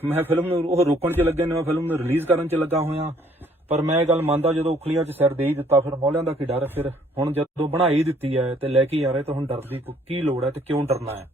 ਮੈਂ ਫਿਲਮ ਨੂੰ ਉਹ ਰੋਕਣ 'ਚ ਲੱਗੇ ਨੇ, ਮੈਂ ਫਿਲਮ ਨੂੰ ਰਿਲੀਜ਼ ਕਰਨ 'ਚ ਲੱਗਾ ਹੋਇਆ। ਪਰ ਮੈਂ ਇਹ ਗੱਲ ਮੰਨਦਾ, ਜਦੋਂ ਉਖਲੀਆਂ 'ਚ ਸਿਰ ਦੇ ਹੀ ਦਿੱਤਾ ਫਿਰ ਮੌਲਿਆਂ ਦਾ ਕੀ ਡਰ। ਫਿਰ ਹੁਣ ਜਦੋਂ ਬਣਾਈ ਦਿੱਤੀ ਹੈ ਤੇ ਲੈ ਕੇ ਆ ਰਹੇ ਤਾਂ ਹੁਣ ਡਰ ਦੀ ਕੀ ਲੋੜ ਹੈ ਤੇ ਕਿਉਂ ਡਰਨਾ ਹੈ?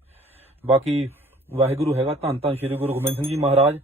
ਬਾਕੀ ਵਾਹਿਗੁਰੂ ਹੈਗਾ, ਧੰਨ ਧੰਨ ਸ਼੍ਰੀ ਗੁਰੂ ਗੋਬਿੰਦ ਸਿੰਘ ਜੀ ਮਹਾਰਾਜ,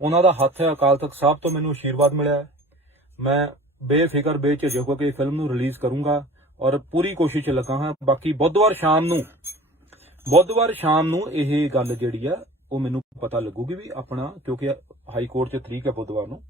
ਉਹਨਾਂ ਦਾ ਹੱਥ ਹੈ। ਅਕਾਲ ਤਖਤ ਸਾਹਿਬ ਤੋਂ ਮੈਨੂੰ ਆਸ਼ੀਰਵਾਦ ਮਿਲਿਆ ਹੈ। ਮੈਂ ਬੇਫਿਕਰ ਬੇਝਿਜਕ ਹੋ ਕੇ ਫਿਲਮ ਨੂੰ ਰਿਲੀਜ਼ ਕਰੂੰਗਾ ਔਰ ਪੂਰੀ ਕੋਸ਼ਿਸ਼ ਲੱਗਾ ਹਾਂ। ਬਾਕੀ ਬੁੱਧਵਾਰ ਸ਼ਾਮ ਨੂੰ ਇਹ ਗੱਲ ਜਿਹੜੀ ਆ ਉਹ ਮੈਨੂੰ ਪਤਾ ਲੱਗੂਗੀ ਵੀ ਆਪਣਾ, ਕਿਉਂਕਿ ਹਾਈ ਕੋਰਟ 'ਚ ਤਰੀਕ ਹੈ ਬੁੱਧਵਾਰ ਨੂੰ।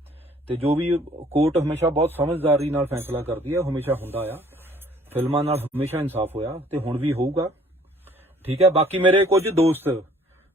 ਤੇ ਜੋ ਵੀ ਕੋਰਟ ਹਮੇਸ਼ਾ ਬਹੁਤ ਸਮਝਦਾਰੀ ਨਾਲ ਫੈਸਲਾ ਕਰਦੀ ਹੈ, ਹਮੇਸ਼ਾ ਹੁੰਦਾ ਆ। ਫਿਲਮਾਂ ਨਾਲ ਹਮੇਸ਼ਾ ਇਨਸਾਫ ਹੋਇਆ ਤੇ ਹੁਣ ਵੀ ਹੋਊਗਾ। ਠੀਕ ਹੈ, ਬਾਕੀ ਮੇਰੇ ਕੁਝ ਦੋਸਤ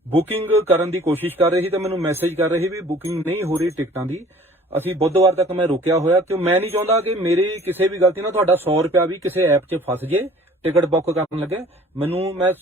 ਬੁਕਿੰਗ ਕਰਨ ਦੀ ਕੋਸ਼ਿਸ਼ ਕਰ ਰਹੇ ਸੀ ਤੇ ਮੈਨੂੰ ਮੈਸੇਜ ਕਰ ਰਹੇ ਸੀ ਵੀ ਬੁਕਿੰਗ ਨਹੀਂ ਹੋ ਰਹੀ ਟਿਕਟਾਂ ਦੀ। ਅਸੀਂ ਬੁੱਧਵਾਰ ਤੱਕ ਮੈਂ ਰੋਕਿਆ ਹੋਇਆ, ਕਿਉਂ ਮੈਂ ਨਹੀਂ ਚਾਹੁੰਦਾ ਕਿ ਮੇਰੀ ਕਿਸੇ ਵੀ ਗਲਤੀ ਨਾਲ ਤੁਹਾਡਾ 100 ਰੁਪਇਆ ਵੀ ਕਿਸੇ ਐਪ 'ਚ ਫਸ ਜੇ ਟਿਕਟ ਬੁੱਕ ਕਰਨ ਲੱਗੇ। ਮੈਂ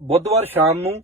ਬੁੱਧਵਾਰ ਸ਼ਾਮ ਨੂੰ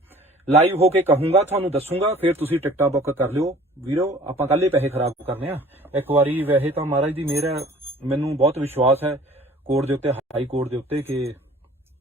ਲਾਈਵ ਹੋ ਕੇ ਕਹੂੰਗਾ, ਤੁਹਾਨੂੰ ਦੱਸੂਗਾ, ਫਿਰ ਤੁਸੀਂ ਟਿਕਟਾਂ ਬੁੱਕ ਕਰ ਲਿਓ ਵੀਰੋ। ਆਪਾਂ ਕੱਲ ਹੀ ਪੈਸੇ ਖਰਾਬ ਕਰਨੇ ਆ ਇੱਕ ਵਾਰੀ। ਵੈਸੇ ਤਾਂ ਮਹਾਰਾਜ ਦੀ ਮਿਹਰ ਹੈ, ਮੈਨੂੰ ਬਹੁਤ ਵਿਸ਼ਵਾਸ ਹੈ ਕੋਰਟ ਦੇ ਉੱਤੇ, ਹਾਈ ਕੋਰਟ ਦੇ ਉੱਤੇ, ਕਿ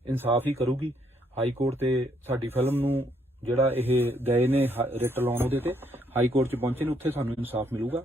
ਇਨਸਾਫ ਹੀ ਕਰੂਗੀ ਹਾਈ ਕੋਰਟ। ਤੇ ਸਾਡੀ ਫਿਲਮ ਨੂੰ ਜਿਹੜਾ ਇਹ ਗਏ ਨੇ ਰਿਟ ਲਾਉਣ, ਉਹਦੇ ਤੇ ਹਾਈ ਕੋਰਟ 'ਚ ਪਹੁੰਚੇ ਨੇ, ਉੱਥੇ ਸਾਨੂੰ ਇਨਸਾਫ ਮਿਲੂਗਾ।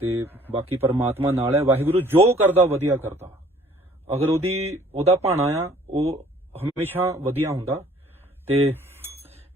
ਤੇ ਬਾਕੀ ਪਰਮਾਤਮਾ ਨਾਲ ਹੈ, ਵਾਹਿਗੁਰੂ ਜੋ ਕਰਦਾ ਵਧੀਆ ਕਰਦਾ। ਅਗਰ ਉਹਦਾ ਭਾਣਾ ਆ ਉਹ ਹਮੇਸ਼ਾ ਵਧੀਆ ਹੁੰਦਾ। ਤੇ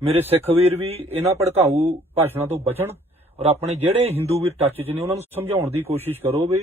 ਮੇਰੇ ਸਿੱਖ ਵੀਰ ਵੀ ਇਹਨਾਂ ਭੜਕਾਊ ਭਾਸ਼ਣਾਂ ਤੋਂ ਬਚਣ ਔਰ ਆਪਣੇ ਜਿਹੜੇ ਹਿੰਦੂ ਵੀਰ ਟੱਚ 'ਚ ਨੇ ਉਹਨਾਂ ਨੂੰ ਸਮਝਾਉਣ ਦੀ ਕੋਸ਼ਿਸ਼ ਕਰੋ ਵੀ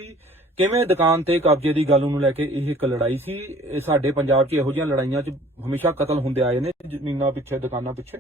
ਕਿਵੇਂ ਦੁਕਾਨ ਤੇ ਕਬਜ਼ੇ ਦੀ ਗੱਲ ਨੂੰ ਲੈ ਕੇ ਇਹ ਇੱਕ ਲੜਾਈ ਸੀ। ਇਹ ਸਾਡੇ ਪੰਜਾਬ 'ਚ ਇਹੋ ਜਿਹੀਆਂ ਲੜਾਈਆਂ 'ਚ ਹਮੇਸ਼ਾ ਕਤਲ ਹੁੰਦੇ ਆਏ ਨੇ, ਜ਼ਮੀਨਾਂ ਪਿੱਛੇ, ਦੁਕਾਨਾਂ ਪਿੱਛੇ।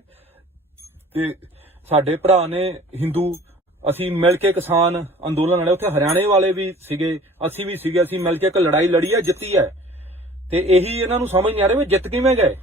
ਤੇ ਸਾਡੇ ਭਰਾ ਨੇ ਹਿੰਦੂ, ਅਸੀਂ ਮਿਲ ਕੇ ਕਿਸਾਨ ਅੰਦੋਲਨ ਲੜੇ, ਉੱਥੇ ਹਰਿਆਣੇ ਵਾਲੇ ਵੀ ਸੀਗੇ, ਅਸੀਂ ਵੀ ਸੀਗੇ, ਅਸੀਂ ਮਿਲ ਕੇ ਇੱਕ ਲੜਾਈ ਲੜੀ ਹੈ, ਜਿੱਤੀ ਹੈ। ਤੇ ਇਹੀ ਇਹਨਾਂ ਨੂੰ ਸਮਝ ਨਹੀਂ ਆ ਰਿਹਾ ਵੀ ਜਿੱਤ ਕਿਵੇਂ ਗਏ।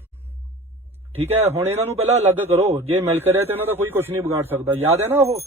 ਠੀਕ ਹੈ, ਹੁਣ ਇਹਨਾਂ ਨੂੰ ਪਹਿਲਾਂ ਅਲੱਗ ਕਰੋ। ਜੇ ਮਿਲ ਕਰਿਆ ਤੇ ਇਹਨਾਂ ਦਾ ਕੋਈ ਕੁਝ ਨਹੀਂ ਵਿਗਾੜ ਸਕਦਾ। ਯਾਦ ਹੈ ਨਾ ਉਹ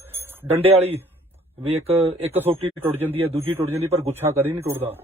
ਡੰਡੇ ਵਾਲੀ ਵੀ ਇੱਕ ਸੋਟੀ ਟੁੱਟ ਜਾਂਦੀ ਹੈ, ਦੂਜੀ ਟੁੱਟ ਜਾਂਦੀ, ਪਰ ਗੁੱਛਾ ਕਦੇ ਨਹੀਂ ਟੁੱਟਦਾ।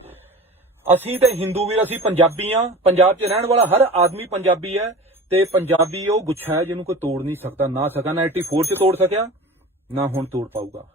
ਅਸੀਂ ਤੇ ਹਿੰਦੂ ਵੀਰ, ਅਸੀਂ ਪੰਜਾਬੀ ਆ। ਪੰਜਾਬ 'ਚ ਰਹਿਣ ਵਾਲਾ ਹਰ ਆਦਮੀ ਪੰਜਾਬੀ ਹੈ ਤੇ ਪੰਜਾਬੀ ਉਹ ਗੁੱਛਾ ਹੈ ਜਿਹਨੂੰ ਕੋਈ ਤੋੜ ਨਹੀਂ ਸਕਦਾ। ਨਾ 84 'ਚ ਤੋੜ ਸਕਿਆ, ਨਾ ਹੁਣ ਤੋੜ ਪਾਊਗਾ।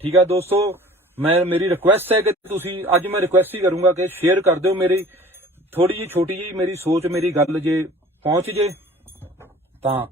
ਠੀਕ ਹੈ ਦੋਸਤੋ, ਮੇਰੀ ਰਿਕੁਐਸਟ ਹੈ ਕਿ ਤੁਸੀਂ, ਅੱਜ ਮੈਂ ਰਿਕੁਐਸਟ ਹੀ ਕਰੂੰਗਾ ਕਿ ਸ਼ੇਅਰ ਕਰ ਦਿਓ। ਮੇਰੀ ਥੋੜੀ ਜਿਹੀ ਛੋਟੀ ਜਿਹੀ ਮੇਰੀ ਸੋਚ, ਮੇਰੀ ਗੱਲ ਜੇ ਪਹੁੰਚ ਜੇ ਤਾਂ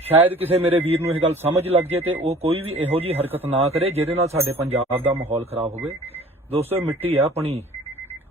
ਸ਼ਾਇਦ ਕਿਸੇ ਮੇਰੇ ਵੀਰ ਨੂੰ ਇਹ ਗੱਲ ਸਮਝ ਲੱਗ ਜੇ ਤੇ ਉਹ ਕੋਈ ਵੀ ਇਹੋ ਜਿਹੀ ਹਰਕਤ ਨਾ ਕਰੇ ਜਿਹਦੇ ਨਾਲ ਸਾਡੇ ਪੰਜਾਬ ਦਾ ਮਾਹੌਲ ਖਰਾਬ ਹੋਵੇ। ਦੋਸਤੋ, ਇਹ ਮਿੱਟੀ ਆ ਆਪਣੀ,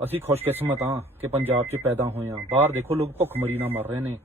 ਅਸੀਂ ਖੁਸ਼ਕਿਸਮਤ ਹਾਂ ਕਿ ਪੰਜਾਬ 'ਚ ਪੈਦਾ ਹੋਏ ਹਾਂ। ਬਾਹਰ ਦੇਖੋ ਲੋਕ ਭੁੱਖਮਰੀ ਨਾਲ ਮਰ ਰਹੇ ਨੇ,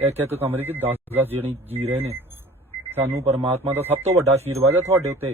ਇੱਕ ਕਮਰੇ 'ਚ 10-10 ਜਣੇ ਜੀ ਰਹੇ ਨੇ। ਸਾਨੂੰ ਪਰਮਾਤਮਾ ਦਾ ਸਭ ਤੋਂ ਵੱਡਾ ਆਸ਼ੀਰਵਾਦ ਹੈ ਤੁਹਾਡੇ ਉੱਤੇ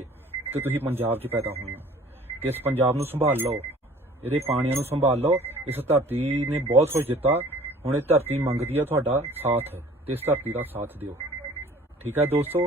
ਕਿ ਤੁਸੀਂ ਪੰਜਾਬ 'ਚ ਪੈਦਾ ਹੋਏ ਹੋ। ਤੇ ਇਸ ਪੰਜਾਬ ਨੂੰ ਸੰਭਾਲ ਲਓ, ਇਹਦੇ ਪਾਣੀਆਂ ਨੂੰ ਸੰਭਾਲ ਲਓ। ਇਸ ਧਰਤੀ ਨੇ ਬਹੁਤ ਕੁਝ ਦਿੱਤਾ, ਹੁਣ ਇਹ ਧਰਤੀ ਮੰਗਦੀ ਹੈ ਤੁਹਾਡਾ ਸਾਥ, ਤੇ ਇਸ ਧਰਤੀ ਦਾ ਸਾਥ ਦਿਓ। ਠੀਕ ਹੈ ਦੋਸਤੋ,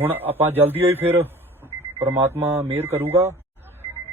ਹੁਣ ਆਪਾਂ ਜਲਦੀ ਹੋਈ ਫਿਰ ਪਰਮਾਤਮਾ ਮਿਹਰ ਕਰੂਗਾ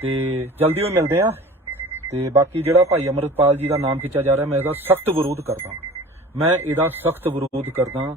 ਤੇ ਜਲਦੀ ਹੋਈ ਮਿਲਦੇ ਆ। ਤੇ ਬਾਕੀ ਜਿਹੜਾ ਭਾਈ ਅਮਰਤਪਾਲ ਜੀ ਦਾ ਨਾਮ ਖਿੱਚਿਆ ਜਾ ਰਿਹਾ, ਮੈਂ ਇਹਦਾ ਸਖਤ ਵਿਰੋਧ ਕਰਦਾ। ਮੈਂ ਇਹਦਾ ਸਖਤ ਵਿਰੋਧ ਕਰਦਾ।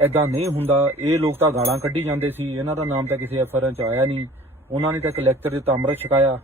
ਐਦਾਂ ਨਹੀਂ ਹੁੰਦਾ। ਇਹ ਲੋਕ ਤਾਂ ਗਾਲਾਂ ਕੱਢੀ ਜਾਂਦੇ ਸੀ, ਇਹਨਾਂ ਦਾ ਨਾਮ ਤਾਂ ਕਿਸੇ ਐਫਆਰ 'ਚ ਆਇਆ ਨਹੀਂ। ਉਹਨਾਂ ਨੇ ਤਾਂ ਇੱਕ ਲੈਕਚਰ ਦਿੱਤਾ, ਅੰਮ੍ਰਿਤ ਛਕਾਇਆ।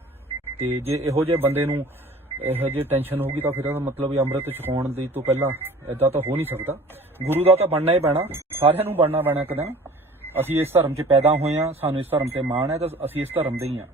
ਤੇ ਜੇ ਇਹੋ ਜਿਹੇ ਬੰਦੇ ਨੂੰ ਇਹੋ ਜਿਹੀ ਟੈਨਸ਼ਨ ਹੋਊਗੀ ਤਾਂ ਫਿਰ ਇਹਦਾ ਮਤਲਬ ਵੀ ਅੰਮ੍ਰਿਤ ਛਕਾਉਣ ਦੀ ਤੋਂ ਪਹਿਲਾਂ ਐਦਾਂ ਤਾਂ ਹੋ ਨਹੀਂ ਸਕਦਾ। ਗੁਰੂ ਦਾ ਤਾਂ ਬਣਨਾ ਹੀ ਪੈਣਾ, ਸਾਰਿਆਂ ਨੂੰ ਬਣਨਾ ਪੈਣਾ ਇੱਕ ਦਿਨ। ਅਸੀਂ ਇਸ ਧਰਮ 'ਚ ਪੈਦਾ ਹੋਏ ਹਾਂ, ਸਾਨੂੰ ਇਸ ਧਰਮ ਤੇ ਮਾਣ ਹੈ, ਤਾਂ ਅਸੀਂ ਇਸ ਧਰਮ ਦੇ ਹੀ ਹਾਂ।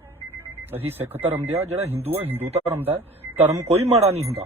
ਅਸੀਂ ਸਿੱਖ ਧਰਮ ਦੇ ਆ। ਜਿਹੜਾ ਹਿੰਦੂ ਆ, ਹਿੰਦੂ ਧਰਮ ਦਾ। ਧਰਮ ਕੋਈ ਮਾੜਾ ਨਹੀਂ ਹੁੰਦਾ,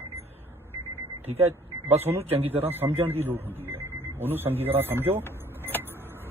ਠੀਕ ਹੈ। ਬਸ ਉਹਨੂੰ ਚੰਗੀ ਤਰ੍ਹਾਂ ਸਮਝਣ ਦੀ ਲੋੜ ਹੁੰਦੀ ਹੈ। ਉਹਨੂੰ ਚੰਗੀ ਤਰ੍ਹਾਂ ਸਮਝੋ।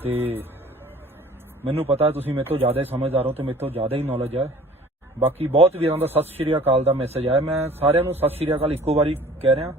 ਤੇ ਮੈਨੂੰ ਪਤਾ ਤੁਸੀਂ ਮੇਰੇ ਤੋਂ ਜ਼ਿਆਦਾ ਸਮਝਦਾਰ ਹੋ ਤੇ ਮੇਰੇ ਤੋਂ ਜ਼ਿਆਦਾ ਹੀ ਨੌਲੇਜ ਹੈ। ਬਾਕੀ ਬਹੁਤ ਵੀਰਾਂ ਦਾ ਸਤਿ ਸ਼੍ਰੀ ਅਕਾਲ ਦਾ ਮੈਸੇਜ ਆਇਆ। ਮੈਂ ਸਾਰਿਆਂ ਨੂੰ ਸਤਿ ਸ਼੍ਰੀ ਅਕਾਲ ਇੱਕੋ ਵਾਰੀ ਕਹਿ ਰਿਹਾ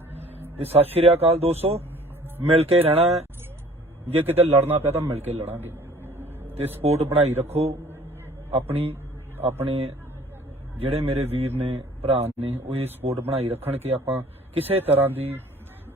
ਤੇ ਸਤਿ ਸ਼੍ਰੀ ਅਕਾਲ ਦੋਸਤੋ। ਮਿਲ ਕੇ ਰਹਿਣਾ ਹੈ। ਜੇ ਕਿਤੇ ਲੜਨਾ ਪਿਆ ਤਾਂ ਮਿਲ ਕੇ ਲੜਾਂਗੇ। ਤੇ ਸਪੋਰਟ ਬਣਾਈ ਰੱਖੋ ਆਪਣੀ। ਆਪਣੇ ਜਿਹੜੇ ਮੇਰੇ ਵੀਰ ਨੇ, ਭਰਾ ਨੇ, ਉਹ ਇਹ ਸਪੋਰਟ ਬਣਾਈ ਰੱਖਣ ਕਿ ਆਪਾਂ ਕਿਸੇ ਤਰ੍ਹਾਂ ਦੀ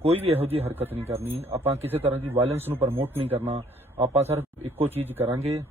ਕੋਈ ਵੀ ਇਹੋ ਜਿਹੀ ਹਰਕਤ ਨਹੀਂ ਕਰਨੀ। ਆਪਾਂ ਕਿਸੇ ਤਰ੍ਹਾਂ ਦੀ ਵਾਇਲੈਂਸ ਨੂੰ ਪ੍ਰਮੋਟ ਨਹੀਂ ਕਰਨਾ। ਆਪਾਂ ਸਿਰਫ ਇੱਕੋ ਚੀਜ਼ ਕਰਾਂਗੇ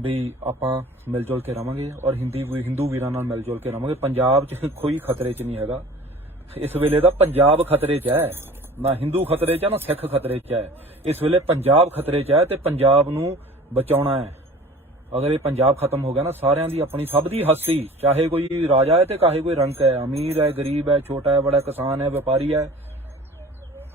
ਵੀ ਆਪਾਂ ਮਿਲ ਜੁਲ ਕੇ ਰਵਾਂਗੇ ਔਰ ਹਿੰਦੂ ਵੀਰਾਂ ਨਾਲ ਮਿਲ ਜੁਲ ਕੇ ਰਵਾਂਗੇ। ਪੰਜਾਬ 'ਚ ਕੋਈ ਖਤਰੇ 'ਚ ਨਹੀਂ ਹੈਗਾ। ਇਸ ਵੇਲੇ ਦਾ ਪੰਜਾਬ ਖਤਰੇ 'ਚ ਹੈ। ਨਾ ਹਿੰਦੂ ਖਤਰੇ 'ਚ ਹੈ, ਨਾ ਸਿੱਖ ਖਤਰੇ 'ਚ ਹੈ। ਇਸ ਵੇਲੇ ਪੰਜਾਬ ਖਤਰੇ 'ਚ ਹੈ ਤੇ ਪੰਜਾਬ ਨੂੰ ਬਚਾਉਣਾ ਹੈ। ਅਗਰ ਇਹ ਪੰਜਾਬ ਖਤਮ ਹੋ ਗਿਆ ਨਾ, ਸਾਰਿਆਂ ਦੀ ਆਪਣੀ ਸਭ ਦੀ ਹੱਸੀ, ਚਾਹੇ ਕੋਈ ਰਾਜਾ ਹੈ ਤੇ ਚਾਹੇ ਕੋਈ ਰੰਕ ਹੈ, ਅਮੀਰ ਹੈ, ਗਰੀਬ ਹੈ, ਛੋਟਾ ਹੈ, ਬੜਾ, ਕਿਸਾਨ ਹੈ, ਵਪਾਰੀ ਹੈ,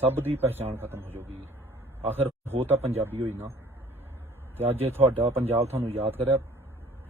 ਸਭ ਦੀ ਪਹਿਚਾਣ ਖਤਮ ਹੋ ਜਾਊਗੀ। ਆਖਰ ਹੋ ਤਾਂ ਪੰਜਾਬੀ ਹੋਈ ਨਾ। ਤੇ ਅੱਜ ਇਹ ਤੁਹਾਡਾ ਪੰਜਾਬ ਤੁਹਾਨੂੰ ਯਾਦ ਕਰਿਆ।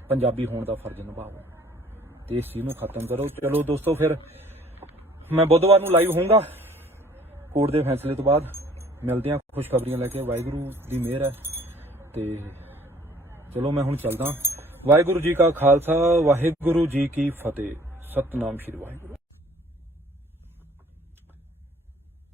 ਪੰਜਾਬੀ ਹੋਣ ਦਾ ਫਰਜ਼ ਨਿਭਾਓ ਤੇ ਇਸ ਚੀਜ਼ ਨੂੰ ਖਤਮ ਕਰੋ। ਚਲੋ ਦੋਸਤੋ, ਫਿਰ ਮੈਂ ਬੁੱਧਵਾਰ ਨੂੰ ਲਾਈਵ ਹੋਊਂਗਾ ਕੋਰਟ ਦੇ ਫੈਸਲੇ ਤੋਂ ਬਾਅਦ। ਮਿਲਦੇ ਹਾਂ ਖੁਸ਼ਖਬਰੀਆਂ ਲੈ ਕੇ। ਵਾਹਿਗੁਰੂ ਦੀ ਮਿਹਰ ਹੈ ਤੇ ਚਲੋ ਮੈਂ ਹੁਣ ਚੱਲਦਾ। ਵਾਹਿਗੁਰੂ ਜੀ ਕਾ ਖਾਲਸਾ, ਵਾਹਿਗੁਰੂ ਜੀ ਕੀ ਫਤਿਹ। ਸਤਨਾਮ ਸ਼੍ਰੀ ਵਾਹਿਗੁਰੂ।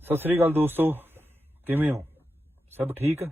ਸਤਿ ਸ੍ਰੀ ਅਕਾਲ ਦੋਸਤੋ, ਕਿਵੇਂ ਹੋ? ਸਭ ਠੀਕ?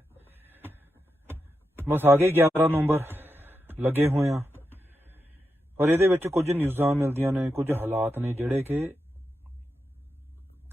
ਬਸ ਆ ਗਏ 11 ਨਵੰਬਰ, ਲੱਗੇ ਹੋਏ ਆ। ਪਰ ਇਹਦੇ ਵਿੱਚ ਕੁਝ ਨਿਊਜ਼ਾਂ ਮਿਲਦੀਆਂ ਨੇ, ਕੁਝ ਹਾਲਾਤ ਨੇ ਜਿਹੜੇ ਕਿ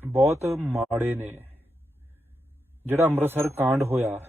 ਬਹੁਤ ਮਾੜੇ ਨੇ। ਜਿਹੜਾ ਅੰਮ੍ਰਿਤਸਰ ਕਾਂਡ ਹੋਇਆ,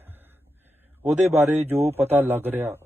ਉਹਦੇ ਬਾਰੇ ਜੋ ਪਤਾ ਲੱਗ ਰਿਹਾ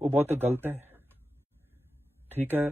ਉਹ ਬਹੁਤ ਗਲਤ ਹੈ, ਠੀਕ ਹੈ।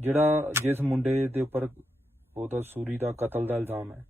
ਜਿਹੜਾ ਜਿਸ ਮੁੰਡੇ ਦੇ ਉੱਪਰ ਉਹਦਾ ਸੂਰੀ ਦਾ ਕਤਲ ਦਾ ਇਲਜ਼ਾਮ ਹੈ,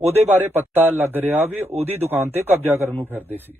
ਉਹਦੇ ਬਾਰੇ ਪਤਾ ਲੱਗ ਰਿਹਾ ਵੀ ਉਹਦੀ ਦੁਕਾਨ ਤੇ ਕਬਜ਼ਾ ਕਰਨ ਨੂੰ ਫਿਰਦੇ ਸੀ।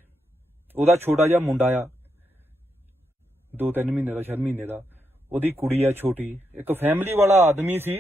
ਉਹਦਾ ਛੋਟਾ ਜਿਹਾ ਮੁੰਡਾ ਆ, 2-3 ਮਹੀਨੇ ਦਾ, ਸ਼ਾਇਦ ਮਹੀਨੇ ਦਾ। ਉਹਦੀ ਕੁੜੀ ਆ ਛੋਟੀ। ਇੱਕ ਫੈਮਿਲੀ ਵਾਲਾ ਆਦਮੀ ਸੀ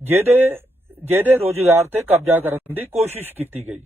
ਜਿਹਦੇ ਰੋਜ਼ਗਾਰ ਤੇ ਕਬਜ਼ਾ ਕਰਨ ਦੀ ਕੋਸ਼ਿਸ਼ ਕੀਤੀ ਗਈ।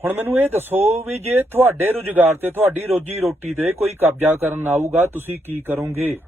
ਹੁਣ ਮੈਨੂੰ ਇਹ ਦੱਸੋ ਵੀ ਜੇ ਤੁਹਾਡੇ ਰੁਜ਼ਗਾਰ ਤੇ, ਤੁਹਾਡੀ ਰੋਜੀ ਰੋਟੀ ਤੇ ਕੋਈ ਕਬਜ਼ਾ ਕਰਨ ਆਊਗਾ, ਤੁਸੀਂ ਕੀ ਕਰੋਗੇ?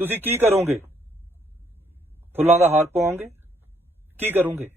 ਤੁਸੀਂ ਕੀ ਕਰੋਗੇ? ਫੁੱਲਾਂ ਦਾ ਹਾਰ ਪਾਓਗੇ? ਕੀ ਕਰੋਗੇ?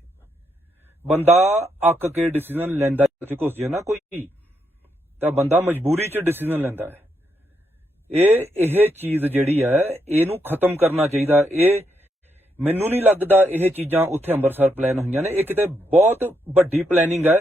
ਬੰਦਾ ਅੱਕ ਕੇ ਡਿਸੀਜਨ ਲੈਂਦਾ, ਘੁਸ ਜੇ ਨਾ ਕੋਈ, ਤਾਂ ਬੰਦਾ ਮਜਬੂਰੀ 'ਚ ਡਿਸੀਜਨ ਲੈਂਦਾ ਹੈ। ਇਹ ਚੀਜ਼ ਜਿਹੜੀ ਹੈ, ਇਹਨੂੰ ਖਤਮ ਕਰਨਾ ਚਾਹੀਦਾ। ਇਹ ਮੈਨੂੰ ਨਹੀਂ ਲੱਗਦਾ ਇਹ ਚੀਜ਼ਾਂ ਉੱਥੇ ਅੰਮ੍ਰਿਤਸਰ ਪਲਾਨ ਹੋਈਆਂ ਨੇ। ਇਹ ਕਿਤੇ ਬਹੁਤ ਵੱਡੀ ਪਲੈਨਿੰਗ ਹੈ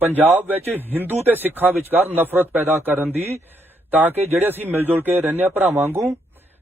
ਪੰਜਾਬ ਵਿੱਚ ਹਿੰਦੂ ਤੇ ਸਿੱਖਾਂ ਵਿਚਕਾਰ ਨਫ਼ਰਤ ਪੈਦਾ ਕਰਨ ਦੀ, ਤਾਂ ਕਿ ਜਿਹੜੇ ਅਸੀਂ ਮਿਲ ਜੁਲ ਕੇ ਰਹਿੰਦੇ ਆ ਭਰਾਵਾਂ ਵਾਂਗੂ।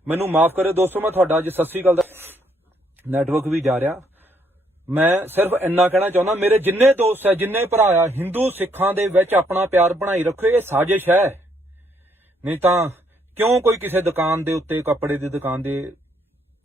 ਮੈਨੂੰ ਮਾਫ ਕਰਿਓ ਦੋਸਤੋ, ਮੈਂ ਤੁਹਾਡਾ ਅੱਜ ਸਤਿ ਸ੍ਰੀ ਅਕਾਲ ਦਾ ਨੈਟਵਰਕ ਵੀ ਜਾ ਰਿਹਾ। ਮੈਂ ਸਿਰਫ ਇੰਨਾ ਕਹਿਣਾ ਚਾਹੁੰਦਾ, ਮੇਰੇ ਜਿੰਨੇ ਦੋਸਤ ਹੈ, ਜਿੰਨੇ ਭਰਾ ਆ, ਹਿੰਦੂ ਸਿੱਖਾਂ ਦੇ ਵਿੱਚ ਆਪਣਾ ਪਿਆਰ ਬਣਾਈ ਰੱਖੋ। ਇਹ ਸਾਜ਼ਿਸ਼ ਹੈ। ਨਹੀਂ ਤਾਂ ਕਿਉਂ ਕੋਈ ਕਿਸੇ ਦੁਕਾਨ ਦੇ ਉੱਤੇ, ਕੱਪੜੇ ਦੀ ਦੁਕਾਨ ਦੇ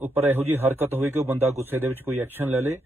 ਉੱਪਰ ਇਹੋ ਜਿਹੀ ਹਰਕਤ ਹੋਈ ਕਿ ਉਹ ਬੰਦਾ ਗੁੱਸੇ ਦੇ ਵਿੱਚ ਕੋਈ ਐਕਸ਼ਨ ਲੈ ਲੇ।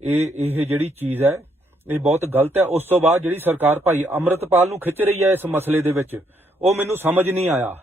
ਇਹ ਜਿਹੜੀ ਚੀਜ਼ ਹੈ, ਇਹ ਬਹੁਤ ਗਲਤ ਹੈ। ਉਸ ਤੋਂ ਬਾਅਦ ਜਿਹੜੀ ਸਰਕਾਰ ਭਾਈ ਅਮਰਤਪਾਲ ਨੂੰ ਖਿੱਚ ਰਹੀ ਹੈ ਇਸ ਮਸਲੇ ਦੇ ਵਿੱਚ, ਉਹ ਮੈਨੂੰ ਸਮਝ ਨਹੀਂ ਆਇਆ।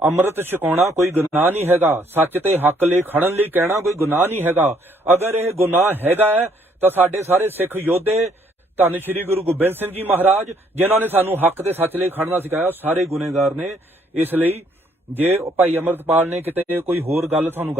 ਅੰਮ੍ਰਿਤ ਛਕਾਉਣਾ ਕੋਈ ਗੁਨਾਹ ਨਹੀਂ ਹੈਗਾ। ਸੱਚ ਤੇ ਹੱਕ ਲਈ ਖੜਨ ਲਈ ਕਹਿਣਾ ਕੋਈ ਗੁਨਾਹ ਨਹੀਂ ਹੈਗਾ। ਅਗਰ ਇਹ ਗੁਨਾਹ ਹੈਗਾ ਹੈ ਤਾਂ ਸਾਡੇ ਸਾਰੇ ਸਿੱਖ ਯੋਧੇ, ਧੰਨ ਸ਼੍ਰੀ ਗੁਰੂ ਗੋਬਿੰਦ ਸਿੰਘ ਜੀ ਮਹਾਰਾਜ, ਜਿਨ੍ਹਾਂ ਨੇ ਸਾਨੂੰ ਹੱਕ ਤੇ ਸੱਚ ਲਈ ਖੜਨਾ ਸਿਖਾਇਆ, ਸਾਰੇ ਗੁਨੇਗਾਰ ਨੇ। ਇਸ ਲਈ ਜੇ ਭਾਈ ਅਮਰਤਪਾਲ ਨੇ ਕਿਤੇ ਕੋਈ ਹੋਰ ਗੱਲ ਤੁਹਾਨੂੰ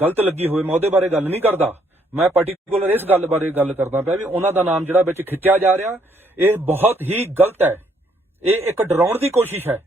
ਗਲਤ ਲੱਗੀ ਹੋਵੇ, ਮੈਂ ਉਹਦੇ ਬਾਰੇ ਗੱਲ ਨਹੀਂ ਕਰਦਾ। ਮੈਂ ਪਾਰਟਿਕੂਲਰ ਇਸ ਗੱਲ ਬਾਰੇ ਗੱਲ ਕਰਦਾ ਪਿਆ ਵੀ ਉਹਨਾਂ ਦਾ ਨਾਮ ਜਿਹੜਾ ਵਿੱਚ ਖਿੱਚਿਆ ਜਾ ਰਿਹਾ, ਇਹ ਬਹੁਤ ਹੀ ਗਲਤ ਹੈ। ਇਹ ਇੱਕ ਡਰਾਉਣ ਦੀ ਕੋਸ਼ਿਸ਼ ਹੈ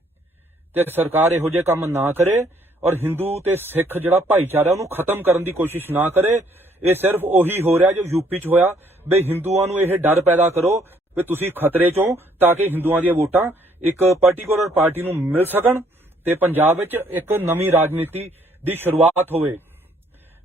ਤੇ ਸਰਕਾਰ ਇਹੋ ਜਿਹੇ ਕੰਮ ਨਾ ਕਰੇ ਔਰ ਹਿੰਦੂ ਤੇ ਸਿੱਖ ਜਿਹੜਾ ਭਾਈਚਾਰਾ ਉਹਨੂੰ ਖਤਮ ਕਰਨ ਦੀ ਕੋਸ਼ਿਸ਼ ਨਾ ਕਰੇ। ਇਹ ਸਿਰਫ ਉਹੀ ਹੋ ਰਿਹਾ ਜੋ ਯੂਪੀ 'ਚ ਹੋਇਆ ਵੀ ਹਿੰਦੂਆਂ ਨੂੰ ਇਹ ਡਰ ਪੈਦਾ ਕਰੋ ਵੀ ਤੁਸੀਂ ਖਤਰੇ 'ਚੋਂ, ਤਾਂ ਕਿ ਹਿੰਦੂਆਂ ਦੀਆਂ ਵੋਟਾਂ ਇੱਕ ਪਾਰਟਿਕੂਲਰ ਪਾਰਟੀ ਨੂੰ ਮਿਲ ਸਕਣ ਤੇ ਪੰਜਾਬ ਵਿੱਚ ਇੱਕ ਨਵੀਂ ਰਾਜਨੀਤੀ ਦੀ ਸ਼ੁਰੂਆਤ ਹੋਵੇ।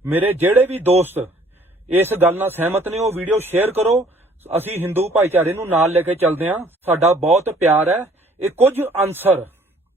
ਮੇਰੇ ਜਿਹੜੇ ਵੀ ਦੋਸਤ ਇਸ ਗੱਲ ਨਾਲ ਸਹਿਮਤ ਨੇ, ਉਹ ਵੀਡੀਓ ਸ਼ੇਅਰ ਕਰੋ। ਅਸੀਂ ਹਿੰਦੂ ਭਾਈਚਾਰੇ ਨੂੰ ਨਾਲ ਲੈ ਕੇ ਚੱਲਦੇ ਹਾਂ। ਸਾਡਾ ਬਹੁਤ ਪਿਆਰ ਹੈ। ਇਹ ਕੁਝ ਅਨਸਰ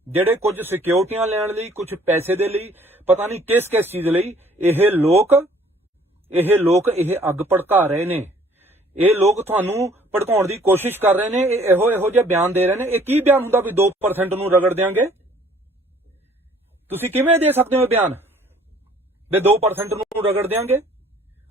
ਜਿਹੜੇ ਕੁਝ ਸਿਕਿਉਰਟੀਆਂ ਲੈਣ ਲਈ, ਕੁਝ ਪੈਸੇ ਦੇ ਲਈ, ਪਤਾ ਨਹੀਂ ਕਿਸ ਚੀਜ਼ ਲਈ ਇਹ ਲੋਕ ਇਹ ਅੱਗ ਭੜਕਾ ਰਹੇ ਨੇ। ਇਹ ਲੋਕ ਤੁਹਾਨੂੰ ਭੜਕਾਉਣ ਦੀ ਕੋਸ਼ਿਸ਼ ਕਰ ਰਹੇ ਨੇ। ਇਹੋ ਜਿਹੇ ਬਿਆਨ ਦੇ ਰਹੇ ਨੇ। ਇਹ ਕੀ ਬਿਆਨ ਹੁੰਦਾ ਵੀ 2% ਨੂੰ ਰਗੜ ਦਿਆਂਗੇ? ਤੁਸੀਂ ਕਿਵੇਂ ਦੇ ਸਕਦੇ ਹੋ ਬਿਆਨ ਵੀ 2% ਨੂੰ ਰਗੜ ਦਿਆਂਗੇ?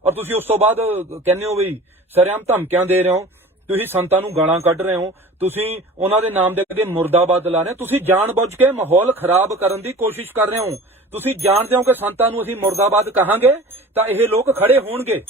ਔਰ ਤੁਸੀਂ ਉਸ ਤੋਂ ਬਾਅਦ ਕਹਿੰਦੇ ਹੋ ਵੀ ਸਰੇਆਮ ਧਮਕੀਆਂ ਦੇ ਰਹੇ ਹੋ, ਤੁਸੀਂ ਸੰਤਾਂ ਨੂੰ ਗਾਲਾਂ ਕੱਢ ਰਹੇ ਹੋ, ਤੁਸੀਂ ਉਹਨਾਂ ਦੇ ਨਾਮ ਦੇ ਅੱਗੇ ਮੁਰਦਾਬਾਦ ਲਾ ਰਹੇ ਹੋ। ਤੁਸੀਂ ਜਾਣਬੁੱਝ ਕੇ ਮਾਹੌਲ ਖਰਾਬ ਕਰਨ ਦੀ ਕੋਸ਼ਿਸ਼ ਕਰ ਰਹੇ ਹੋ। ਤੁਸੀਂ ਜਾਣਦੇ ਹੋ ਕਿ ਸੰਤਾਂ ਨੂੰ ਅਸੀਂ ਮੁਰਦਾਬਾਦ ਕਹਾਂਗੇ ਤਾਂ ਇਹ ਲੋਕ ਖੜੇ ਹੋਣਗੇ।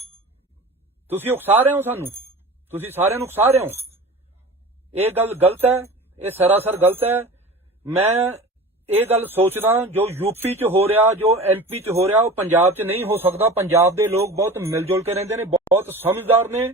ਤੁਸੀਂ ਉਕਸਾ ਰਹੇ ਹੋ ਸਾਨੂੰ, ਤੁਸੀਂ ਸਾਰਿਆਂ ਨੂੰ ਉਕਸਾ ਰਹੇ ਹੋ। ਇਹ ਗੱਲ ਗਲਤ ਹੈ, ਇਹ ਸਰਾਸਰ ਗਲਤ ਹੈ। ਮੈਂ ਇਹ ਗੱਲ ਸੋਚਦਾ ਜੋ ਯੂਪੀ 'ਚ ਹੋ ਰਿਹਾ, ਜੋ ਐਮਪੀ 'ਚ ਹੋ ਰਿਹਾ, ਉਹ ਪੰਜਾਬ 'ਚ ਨਹੀਂ ਹੋ ਸਕਦਾ। ਪੰਜਾਬ ਦੇ ਲੋਕ ਬਹੁਤ ਮਿਲ ਜੁਲ ਕੇ ਰਹਿੰਦੇ ਨੇ, ਬਹੁਤ ਸਮਝਦਾਰ ਨੇ,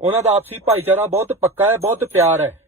ਉਹਨਾਂ ਦਾ ਆਪਸੀ ਭਾਈਚਾਰਾ ਬਹੁਤ ਪੱਕਾ ਹੈ, ਬਹੁਤ ਪਿਆਰ ਹੈ।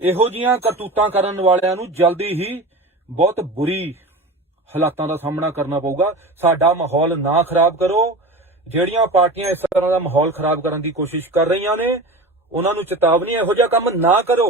ਇਹੋ ਜੀਆਂ ਕਰਤੂਤਾਂ ਕਰਨ ਵਾਲਿਆਂ ਨੂੰ ਜਲਦੀ ਹੀ ਬਹੁਤ ਬੁਰੀ ਹਾਲਾਤਾਂ ਦਾ ਸਾਹਮਣਾ ਕਰਨਾ ਪਊਗਾ। ਸਾਡਾ ਮਾਹੌਲ ਨਾ ਖਰਾਬ ਕਰੋ। ਜਿਹੜੀਆਂ ਪਾਰਟੀਆਂ ਇਸ ਤਰ੍ਹਾਂ ਦਾ ਮਾਹੌਲ ਖਰਾਬ ਕਰਨ ਦੀ ਕੋਸ਼ਿਸ਼ ਕਰ ਰਹੀਆਂ ਨੇ, ਉਹਨਾਂ ਨੂੰ ਚੇਤਾਵਨੀ, ਇਹੋ ਜਿਹਾ ਕੰਮ ਨਾ ਕਰੋ।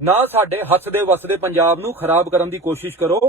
ਨਾ ਸਾਡੇ ਹੱਸਦੇ ਵਸਦੇ ਪੰਜਾਬ ਨੂੰ ਖਰਾਬ ਕਰਨ ਦੀ ਕੋਸ਼ਿਸ਼ ਕਰੋ।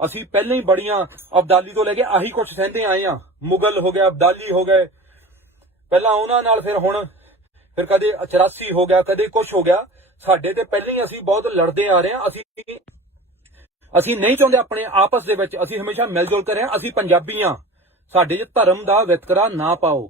ਅਸੀਂ ਪਹਿਲਾਂ ਹੀ ਬੜੀਆਂ ਅਬਦਾਲੀ ਤੋਂ ਲੈ ਕੇ ਆਹੀ ਕੁਝ ਸਹਿੰਦੇ ਆਏ ਆ। ਮੁਗਲ ਹੋ ਗਿਆ, ਅਬਦਾਲੀ ਹੋ ਗਏ, ਪਹਿਲਾਂ ਉਹਨਾਂ ਨਾਲ, ਫਿਰ ਕਦੇ 84 ਹੋ ਗਿਆ, ਕਦੇ ਕੁਝ ਹੋ ਗਿਆ। ਸਾਡੇ ਤੇ ਪਹਿਲਾਂ ਹੀ ਅਸੀਂ ਬਹੁਤ ਲੜਦੇ ਆ ਰਹੇ ਹਾਂ। ਅਸੀਂ ਨਹੀਂ ਚਾਹੁੰਦੇ ਆਪਣੇ ਆਪਸ ਦੇ ਵਿੱਚ, ਅਸੀਂ ਹਮੇਸ਼ਾ ਮਿਲ ਜੁਲ ਕੇ ਰਹੇ ਹਾਂ। ਅਸੀਂ ਪੰਜਾਬੀ ਹਾਂ। ਸਾਡੇ 'ਚ ਧਰਮ ਦਾ ਵਿਤਕਰਾ ਨਾ ਪਾਓ।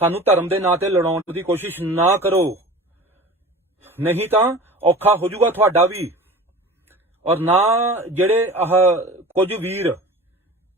ਸਾਨੂੰ ਧਰਮ ਦੇ ਨਾਂ ਤੇ ਲੜਾਉਣ ਦੀ ਕੋਸ਼ਿਸ਼ ਨਾ ਕਰੋ, ਨਹੀਂ ਤਾਂ ਔਖਾ ਹੋ ਜਾਊਗਾ ਤੁਹਾਡਾ ਵੀ। ਔਰ ਨਾ ਜਿਹੜੇ ਕੁਝ ਵੀਰ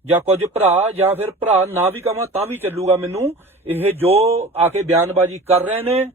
ਜਾਂ ਕੁਝ ਭਰਾ, ਜਾਂ ਫਿਰ ਭਰਾ ਨਾ ਵੀ ਕਵਾਂ ਤਾਂ ਵੀ ਚੱਲੂਗਾ ਮੈਨੂੰ, ਇਹ ਜੋ ਆ ਕੇ ਬਿਆਨਬਾਜ਼ੀ ਕਰ ਰਹੇ ਨੇ,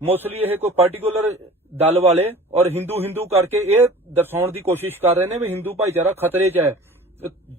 ਮੋਸਟਲੀ ਇਹ ਕੋਈ ਪਾਰਟਿਕੂਲਰ ਦਲ ਵਾਲੇ ਔਰ ਹਿੰਦੂ ਕਰਕੇ ਇਹ ਦਰਸਾਉਣ ਦੀ ਕੋਸ਼ਿਸ਼ ਕਰ ਰਹੇ ਨੇ ਵੀ ਹਿੰਦੂ ਭਾਈਚਾਰਾ ਖਤਰੇ 'ਚ ਹੈ।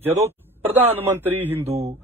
ਜਦੋਂ ਪ੍ਰਧਾਨ ਮੰਤਰੀ ਹਿੰਦੂ,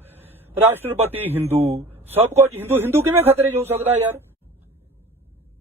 ਰਾਸ਼ਟਰਪਤੀ ਹਿੰਦੂ, ਸਭ ਕੁਝ ਹਿੰਦੂ ਕਿਵੇਂ ਖਤਰੇ 'ਚ ਹੋ ਸਕਦਾ ਯਾਰ?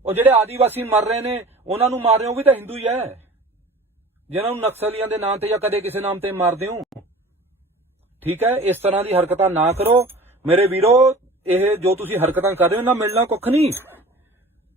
ਉਹ ਜਿਹੜੇ ਆਦੀਵਾਸੀ ਮਰ ਰਹੇ ਨੇ, ਉਹਨਾਂ ਨੂੰ ਮਾਰ ਰਹੇ ਹੋ ਵੀ ਤਾਂ ਹਿੰਦੂ ਹੀ ਹੈ, ਜਿਹਨਾਂ ਨੂੰ ਨਕਸਲੀਆਂ ਦੇ ਨਾਂ ਤੇ ਜਾਂ ਕਦੇ ਕਿਸੇ ਨਾਮ ਤੇ ਮਾਰਦੇ ਹੋ। ਠੀਕ ਹੈ, ਇਸ ਤਰ੍ਹਾਂ ਦੀ ਹਰਕਤਾਂ ਨਾ ਕਰੋ ਮੇਰੇ ਵੀਰੋ। ਇਹ ਜੋ ਤੁਸੀਂ ਹਰਕਤਾਂ ਕਰ ਰਹੇ ਹੋ ਨਾ, ਮਿਲਣਾ ਕੁੱਖ ਨਹੀਂ।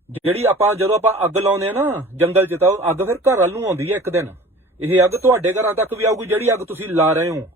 ਜਦੋਂ ਆਪਾਂ ਅੱਗ ਲਾਉਂਦੇ ਆ ਨਾ ਜੰਗਲ 'ਚ, ਤਾਂ ਉਹ ਅੱਗ ਫਿਰ ਘਰ ਵੱਲ ਨੂੰ ਆਉਂਦੀ ਹੈ ਇੱਕ ਦਿਨ। ਇਹ ਅੱਗ ਤੁਹਾਡੇ ਘਰਾਂ ਤੱਕ ਵੀ ਆਊਗੀ। ਜਿਹੜੀ ਅੱਗ ਤੁਸੀਂ ਲਾ ਰਹੇ ਹੋ,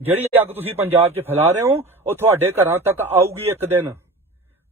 ਜਿਹੜੀ ਅੱਗ ਤੁਸੀਂ ਪੰਜਾਬ 'ਚ ਫੈਲਾ ਰਹੇ ਹੋ, ਉਹ ਤੁਹਾਡੇ ਘਰਾਂ ਤੱਕ ਆਊਗੀ ਇੱਕ ਦਿਨ।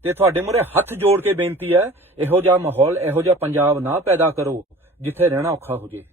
ਤੇ ਤੁਹਾਡੇ ਮੂਹਰੇ ਹੱਥ ਜੋੜ ਕੇ ਬੇਨਤੀ ਹੈ, ਇਹੋ ਜਿਹਾ ਮਾਹੌਲ, ਇਹੋ ਜਿਹਾ ਪੰਜਾਬ ਨਾ ਪੈਦਾ ਕਰੋ ਜਿੱਥੇ ਰਹਿਣਾ ਔਖਾ ਹੋ ਜੇ।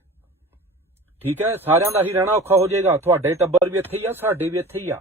ਠੀਕ ਹੈ, ਸਾਰਿਆਂ ਦਾ ਹੀ ਰਹਿਣਾ ਔਖਾ ਹੋ ਜਾਏਗਾ। ਤੁਹਾਡੇ ਟੱਬਰ ਵੀ ਇੱਥੇ ਹੀ ਆ, ਸਾਡੇ ਵੀ ਇੱਥੇ ਹੀ ਆ।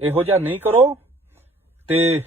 ਇਹੋ ਜਿਹਾ ਨਹੀਂ ਕਰੋ। ਤੇ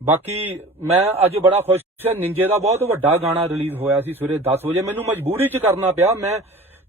ਬਾਕੀ ਮੈਂ ਅੱਜ ਬੜਾ ਖੁਸ਼ ਹਾਂ, ਨਿੰਜੇ ਦਾ ਬਹੁਤ ਵੱਡਾ ਗਾਣਾ ਰਿਲੀਜ਼ ਹੋਇਆ ਸੀ ਸਵੇਰੇ 10 ਵਜੇ। ਮੈਨੂੰ ਮਜਬੂਰੀ 'ਚ ਕਰਨਾ ਪਿਆ,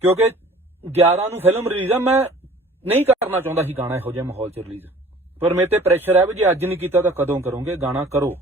ਕਿਉਂਕਿ 11 ਨੂੰ ਫਿਲਮ ਰਿਲੀਜ਼ ਆ। ਮੈਂ ਨਹੀਂ ਕਰਨਾ ਚਾਹੁੰਦਾ ਸੀ ਗਾਣਾ ਇਹੋ ਜਿਹੇ ਮਾਹੌਲ 'ਚ ਰਿਲੀਜ਼, ਪਰ ਮੇਰੇ ਤੇ ਪ੍ਰੈਸ਼ਰ ਹੈ ਵੀ ਜੇ ਅੱਜ ਨਹੀਂ ਕੀਤਾ ਤਾਂ ਕਦੋਂ ਕਰੋਗੇ? ਗਾਣਾ ਕਰੋ,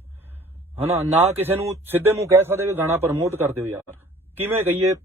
ਹਨਾ। ਨਾ ਕਿਸੇ ਨੂੰ ਸਿੱਧੇ ਮੂੰਹ ਕਹਿ ਸਕਦੇ ਵੀ ਗਾਣਾ ਪ੍ਰਮੋਟ ਕਰ ਦਿਓ ਯਾਰ। ਕਿਵੇਂ ਕਹੀਏ,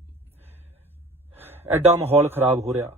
ਐਡਾ ਮਾਹੌਲ ਖਰਾਬ ਹੋ ਰਿਹਾ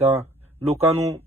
ਤਾਂ ਲੋਕਾਂ ਨੂੰ।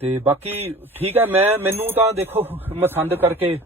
ਤੇ ਬਾਕੀ ਠੀਕ ਹੈ, ਮੈਨੂੰ ਤਾਂ ਦੇਖੋ ਮਸੰਦ ਕਰਕੇ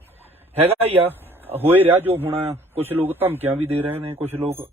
ਹੈਗਾ ਹੀ ਆ, ਹੋਏ ਰਿਹਾ ਜੋ ਹੋਣਾ। ਕੁਝ ਲੋਕ ਧਮਕੀਆਂ ਵੀ ਦੇ ਰਹੇ ਨੇ, ਕੁਝ ਲੋਕ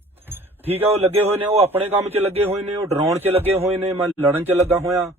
ਠੀਕ ਹੈ ਉਹ ਲੱਗੇ ਹੋਏ ਨੇ, ਉਹ ਆਪਣੇ ਕੰਮ 'ਚ ਲੱਗੇ ਹੋਏ ਨੇ, ਉਹ ਡਰਾਉਣ 'ਚ ਲੱਗੇ ਹੋਏ ਨੇ। ਮੈਂ ਲੜਨ 'ਚ ਲੱਗਾ ਹੋਇਆ,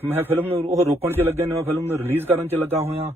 ਮੈਂ ਫਿਲਮ ਨੂੰ ਉਹ ਰੋਕਣ 'ਚ ਲੱਗੇ ਨੇ, ਮੈਂ ਫਿਲਮ ਨੂੰ ਰਿਲੀਜ਼ ਕਰਨ 'ਚ ਲੱਗਾ ਹੋਇਆ।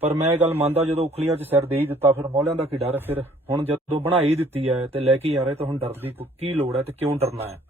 ਪਰ ਮੈਂ ਇਹ ਗੱਲ ਮੰਨਦਾ, ਜਦੋਂ ਉਖਲੀਆਂ 'ਚ ਸਿਰ ਦੇ ਹੀ ਦਿੱਤਾ, ਫਿਰ ਮੌਲਿਆਂ ਦਾ ਕੀ ਡਰ। ਫਿਰ ਹੁਣ ਜਦੋਂ ਬਣਾਈ ਦਿੱਤੀ ਹੈ ਤੇ ਲੈ ਕੇ ਆ ਰਹੇ, ਤਾਂ ਹੁਣ ਡਰ ਦੀ ਕੀ ਲੋੜ ਹੈ ਤੇ ਕਿਉਂ ਡਰਨਾ ਹੈ?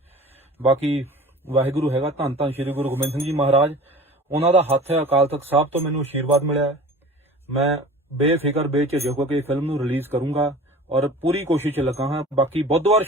ਬਾਕੀ ਵਾਹਿਗੁਰੂ ਹੈਗਾ, ਧੰਨ ਧੰਨ ਸ਼੍ਰੀ ਗੁਰੂ ਗੋਬਿੰਦ ਸਿੰਘ ਜੀ ਮਹਾਰਾਜ, ਉਹਨਾਂ ਦਾ ਹੱਥ ਹੈ। ਅਕਾਲ ਤਖਤ ਸਾਹਿਬ ਤੋਂ ਮੈਨੂੰ ਆਸ਼ੀਰਵਾਦ ਮਿਲਿਆ ਹੈ। ਮੈਂ ਬੇਫਿਕਰ ਬੇਝਿਜਕ ਹੋ ਕੇ ਫਿਲਮ ਨੂੰ ਰਿਲੀਜ਼ ਕਰੂੰਗਾ ਔਰ ਪੂਰੀ ਕੋਸ਼ਿਸ਼ ਲੱਗਾ ਹਾਂ। ਬਾਕੀ ਬੁੱਧਵਾਰ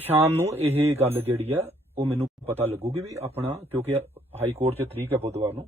ਸ਼ਾਮ ਨੂੰ ਇਹ ਗੱਲ ਜਿਹੜੀ ਆ ਉਹ ਮੈਨੂੰ ਪਤਾ ਲੱਗੂਗੀ ਵੀ ਆਪਣਾ, ਕਿਉਂਕਿ ਹਾਈ ਕੋਰਟ 'ਚ ਤਰੀਕ ਹੈ ਬੁੱਧਵਾਰ ਨੂੰ।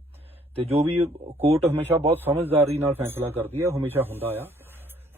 ਤੇ ਜੋ ਵੀ ਕੋਰਟ ਹਮੇਸ਼ਾ ਬਹੁਤ ਸਮਝਦਾਰੀ ਨਾਲ ਫੈਸਲਾ ਕਰਦੀ ਹੈ, ਹਮੇਸ਼ਾ ਹੁੰਦਾ ਆ।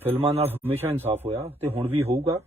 ਫਿਲਮਾਂ ਨਾਲ ਹਮੇਸ਼ਾ ਇਨਸਾਫ ਹੋਇਆ ਤੇ ਹੁਣ ਵੀ ਹੋਊਗਾ।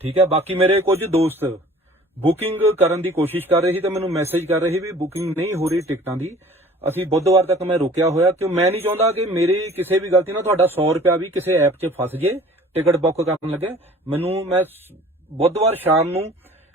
ਠੀਕ ਹੈ, ਬਾਕੀ ਮੇਰੇ ਕੁਝ ਦੋਸਤ ਬੁਕਿੰਗ ਕਰਨ ਦੀ ਕੋਸ਼ਿਸ਼ ਕਰ ਰਹੇ ਸੀ ਤੇ ਮੈਨੂੰ ਮੈਸੇਜ ਕਰ ਰਹੇ ਸੀ ਵੀ ਬੁਕਿੰਗ ਨਹੀਂ ਹੋ ਰਹੀ ਟਿਕਟਾਂ ਦੀ। ਅਸੀਂ ਬੁੱਧਵਾਰ ਤੱਕ ਮੈਂ ਰੋਕਿਆ ਹੋਇਆ, ਕਿਉਂ ਮੈਂ ਨਹੀਂ ਚਾਹੁੰਦਾ ਕਿ ਮੇਰੀ ਕਿਸੇ ਵੀ ਗਲਤੀ ਨਾਲ ਤੁਹਾਡਾ 100 ਰੁਪਇਆ ਵੀ ਕਿਸੇ ਐਪ 'ਚ ਫਸ ਜੇ ਟਿਕਟ ਬੁੱਕ ਕਰਨ ਲੱਗੇ। ਮੈਂ ਬੁੱਧਵਾਰ ਸ਼ਾਮ ਨੂੰ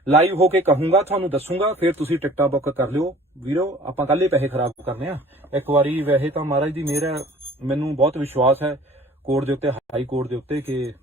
ਲਾਈਵ ਹੋ ਕੇ ਕਹੂੰਗਾ, ਤੁਹਾਨੂੰ ਦੱਸੂਗਾ, ਫਿਰ ਤੁਸੀਂ ਟਿਕਟਾਂ ਬੁੱਕ ਕਰ ਲਿਓ ਵੀਰੋ। ਆਪਾਂ ਕੱਲ ਹੀ ਪੈਸੇ ਖਰਾਬ ਕਰਨੇ ਆ ਇੱਕ ਵਾਰੀ। ਵੈਸੇ ਤਾਂ ਮਹਾਰਾਜ ਦੀ ਮਿਹਰ ਹੈ, ਮੈਨੂੰ ਬਹੁਤ ਵਿਸ਼ਵਾਸ ਹੈ ਕੋਰਟ ਦੇ ਉੱਤੇ, ਹਾਈ ਕੋਰਟ ਦੇ ਉੱਤੇ, ਕਿ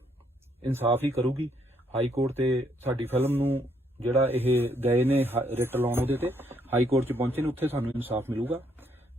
ਇਨਸਾਫ ਹੀ ਕਰੂਗੀ ਹਾਈ ਕੋਰਟ। ਤੇ ਸਾਡੀ ਫਿਲਮ ਨੂੰ ਜਿਹੜਾ ਇਹ ਗਏ ਨੇ ਰਿਟ ਲਾਉਣ, ਉਹਦੇ ਤੇ ਹਾਈ ਕੋਰਟ 'ਚ ਪਹੁੰਚੇ ਨੇ, ਉੱਥੇ ਸਾਨੂੰ ਇਨਸਾਫ ਮਿਲੂਗਾ।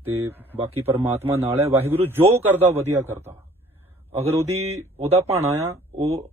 ਤੇ ਬਾਕੀ ਪਰਮਾਤਮਾ ਨਾਲ ਹੈ, ਵਾਹਿਗੁਰੂ ਜੋ ਕਰਦਾ ਵਧੀਆ ਕਰਦਾ। ਅਗਰ ਉਹਦਾ ਭਾਣਾ ਆ ਉਹ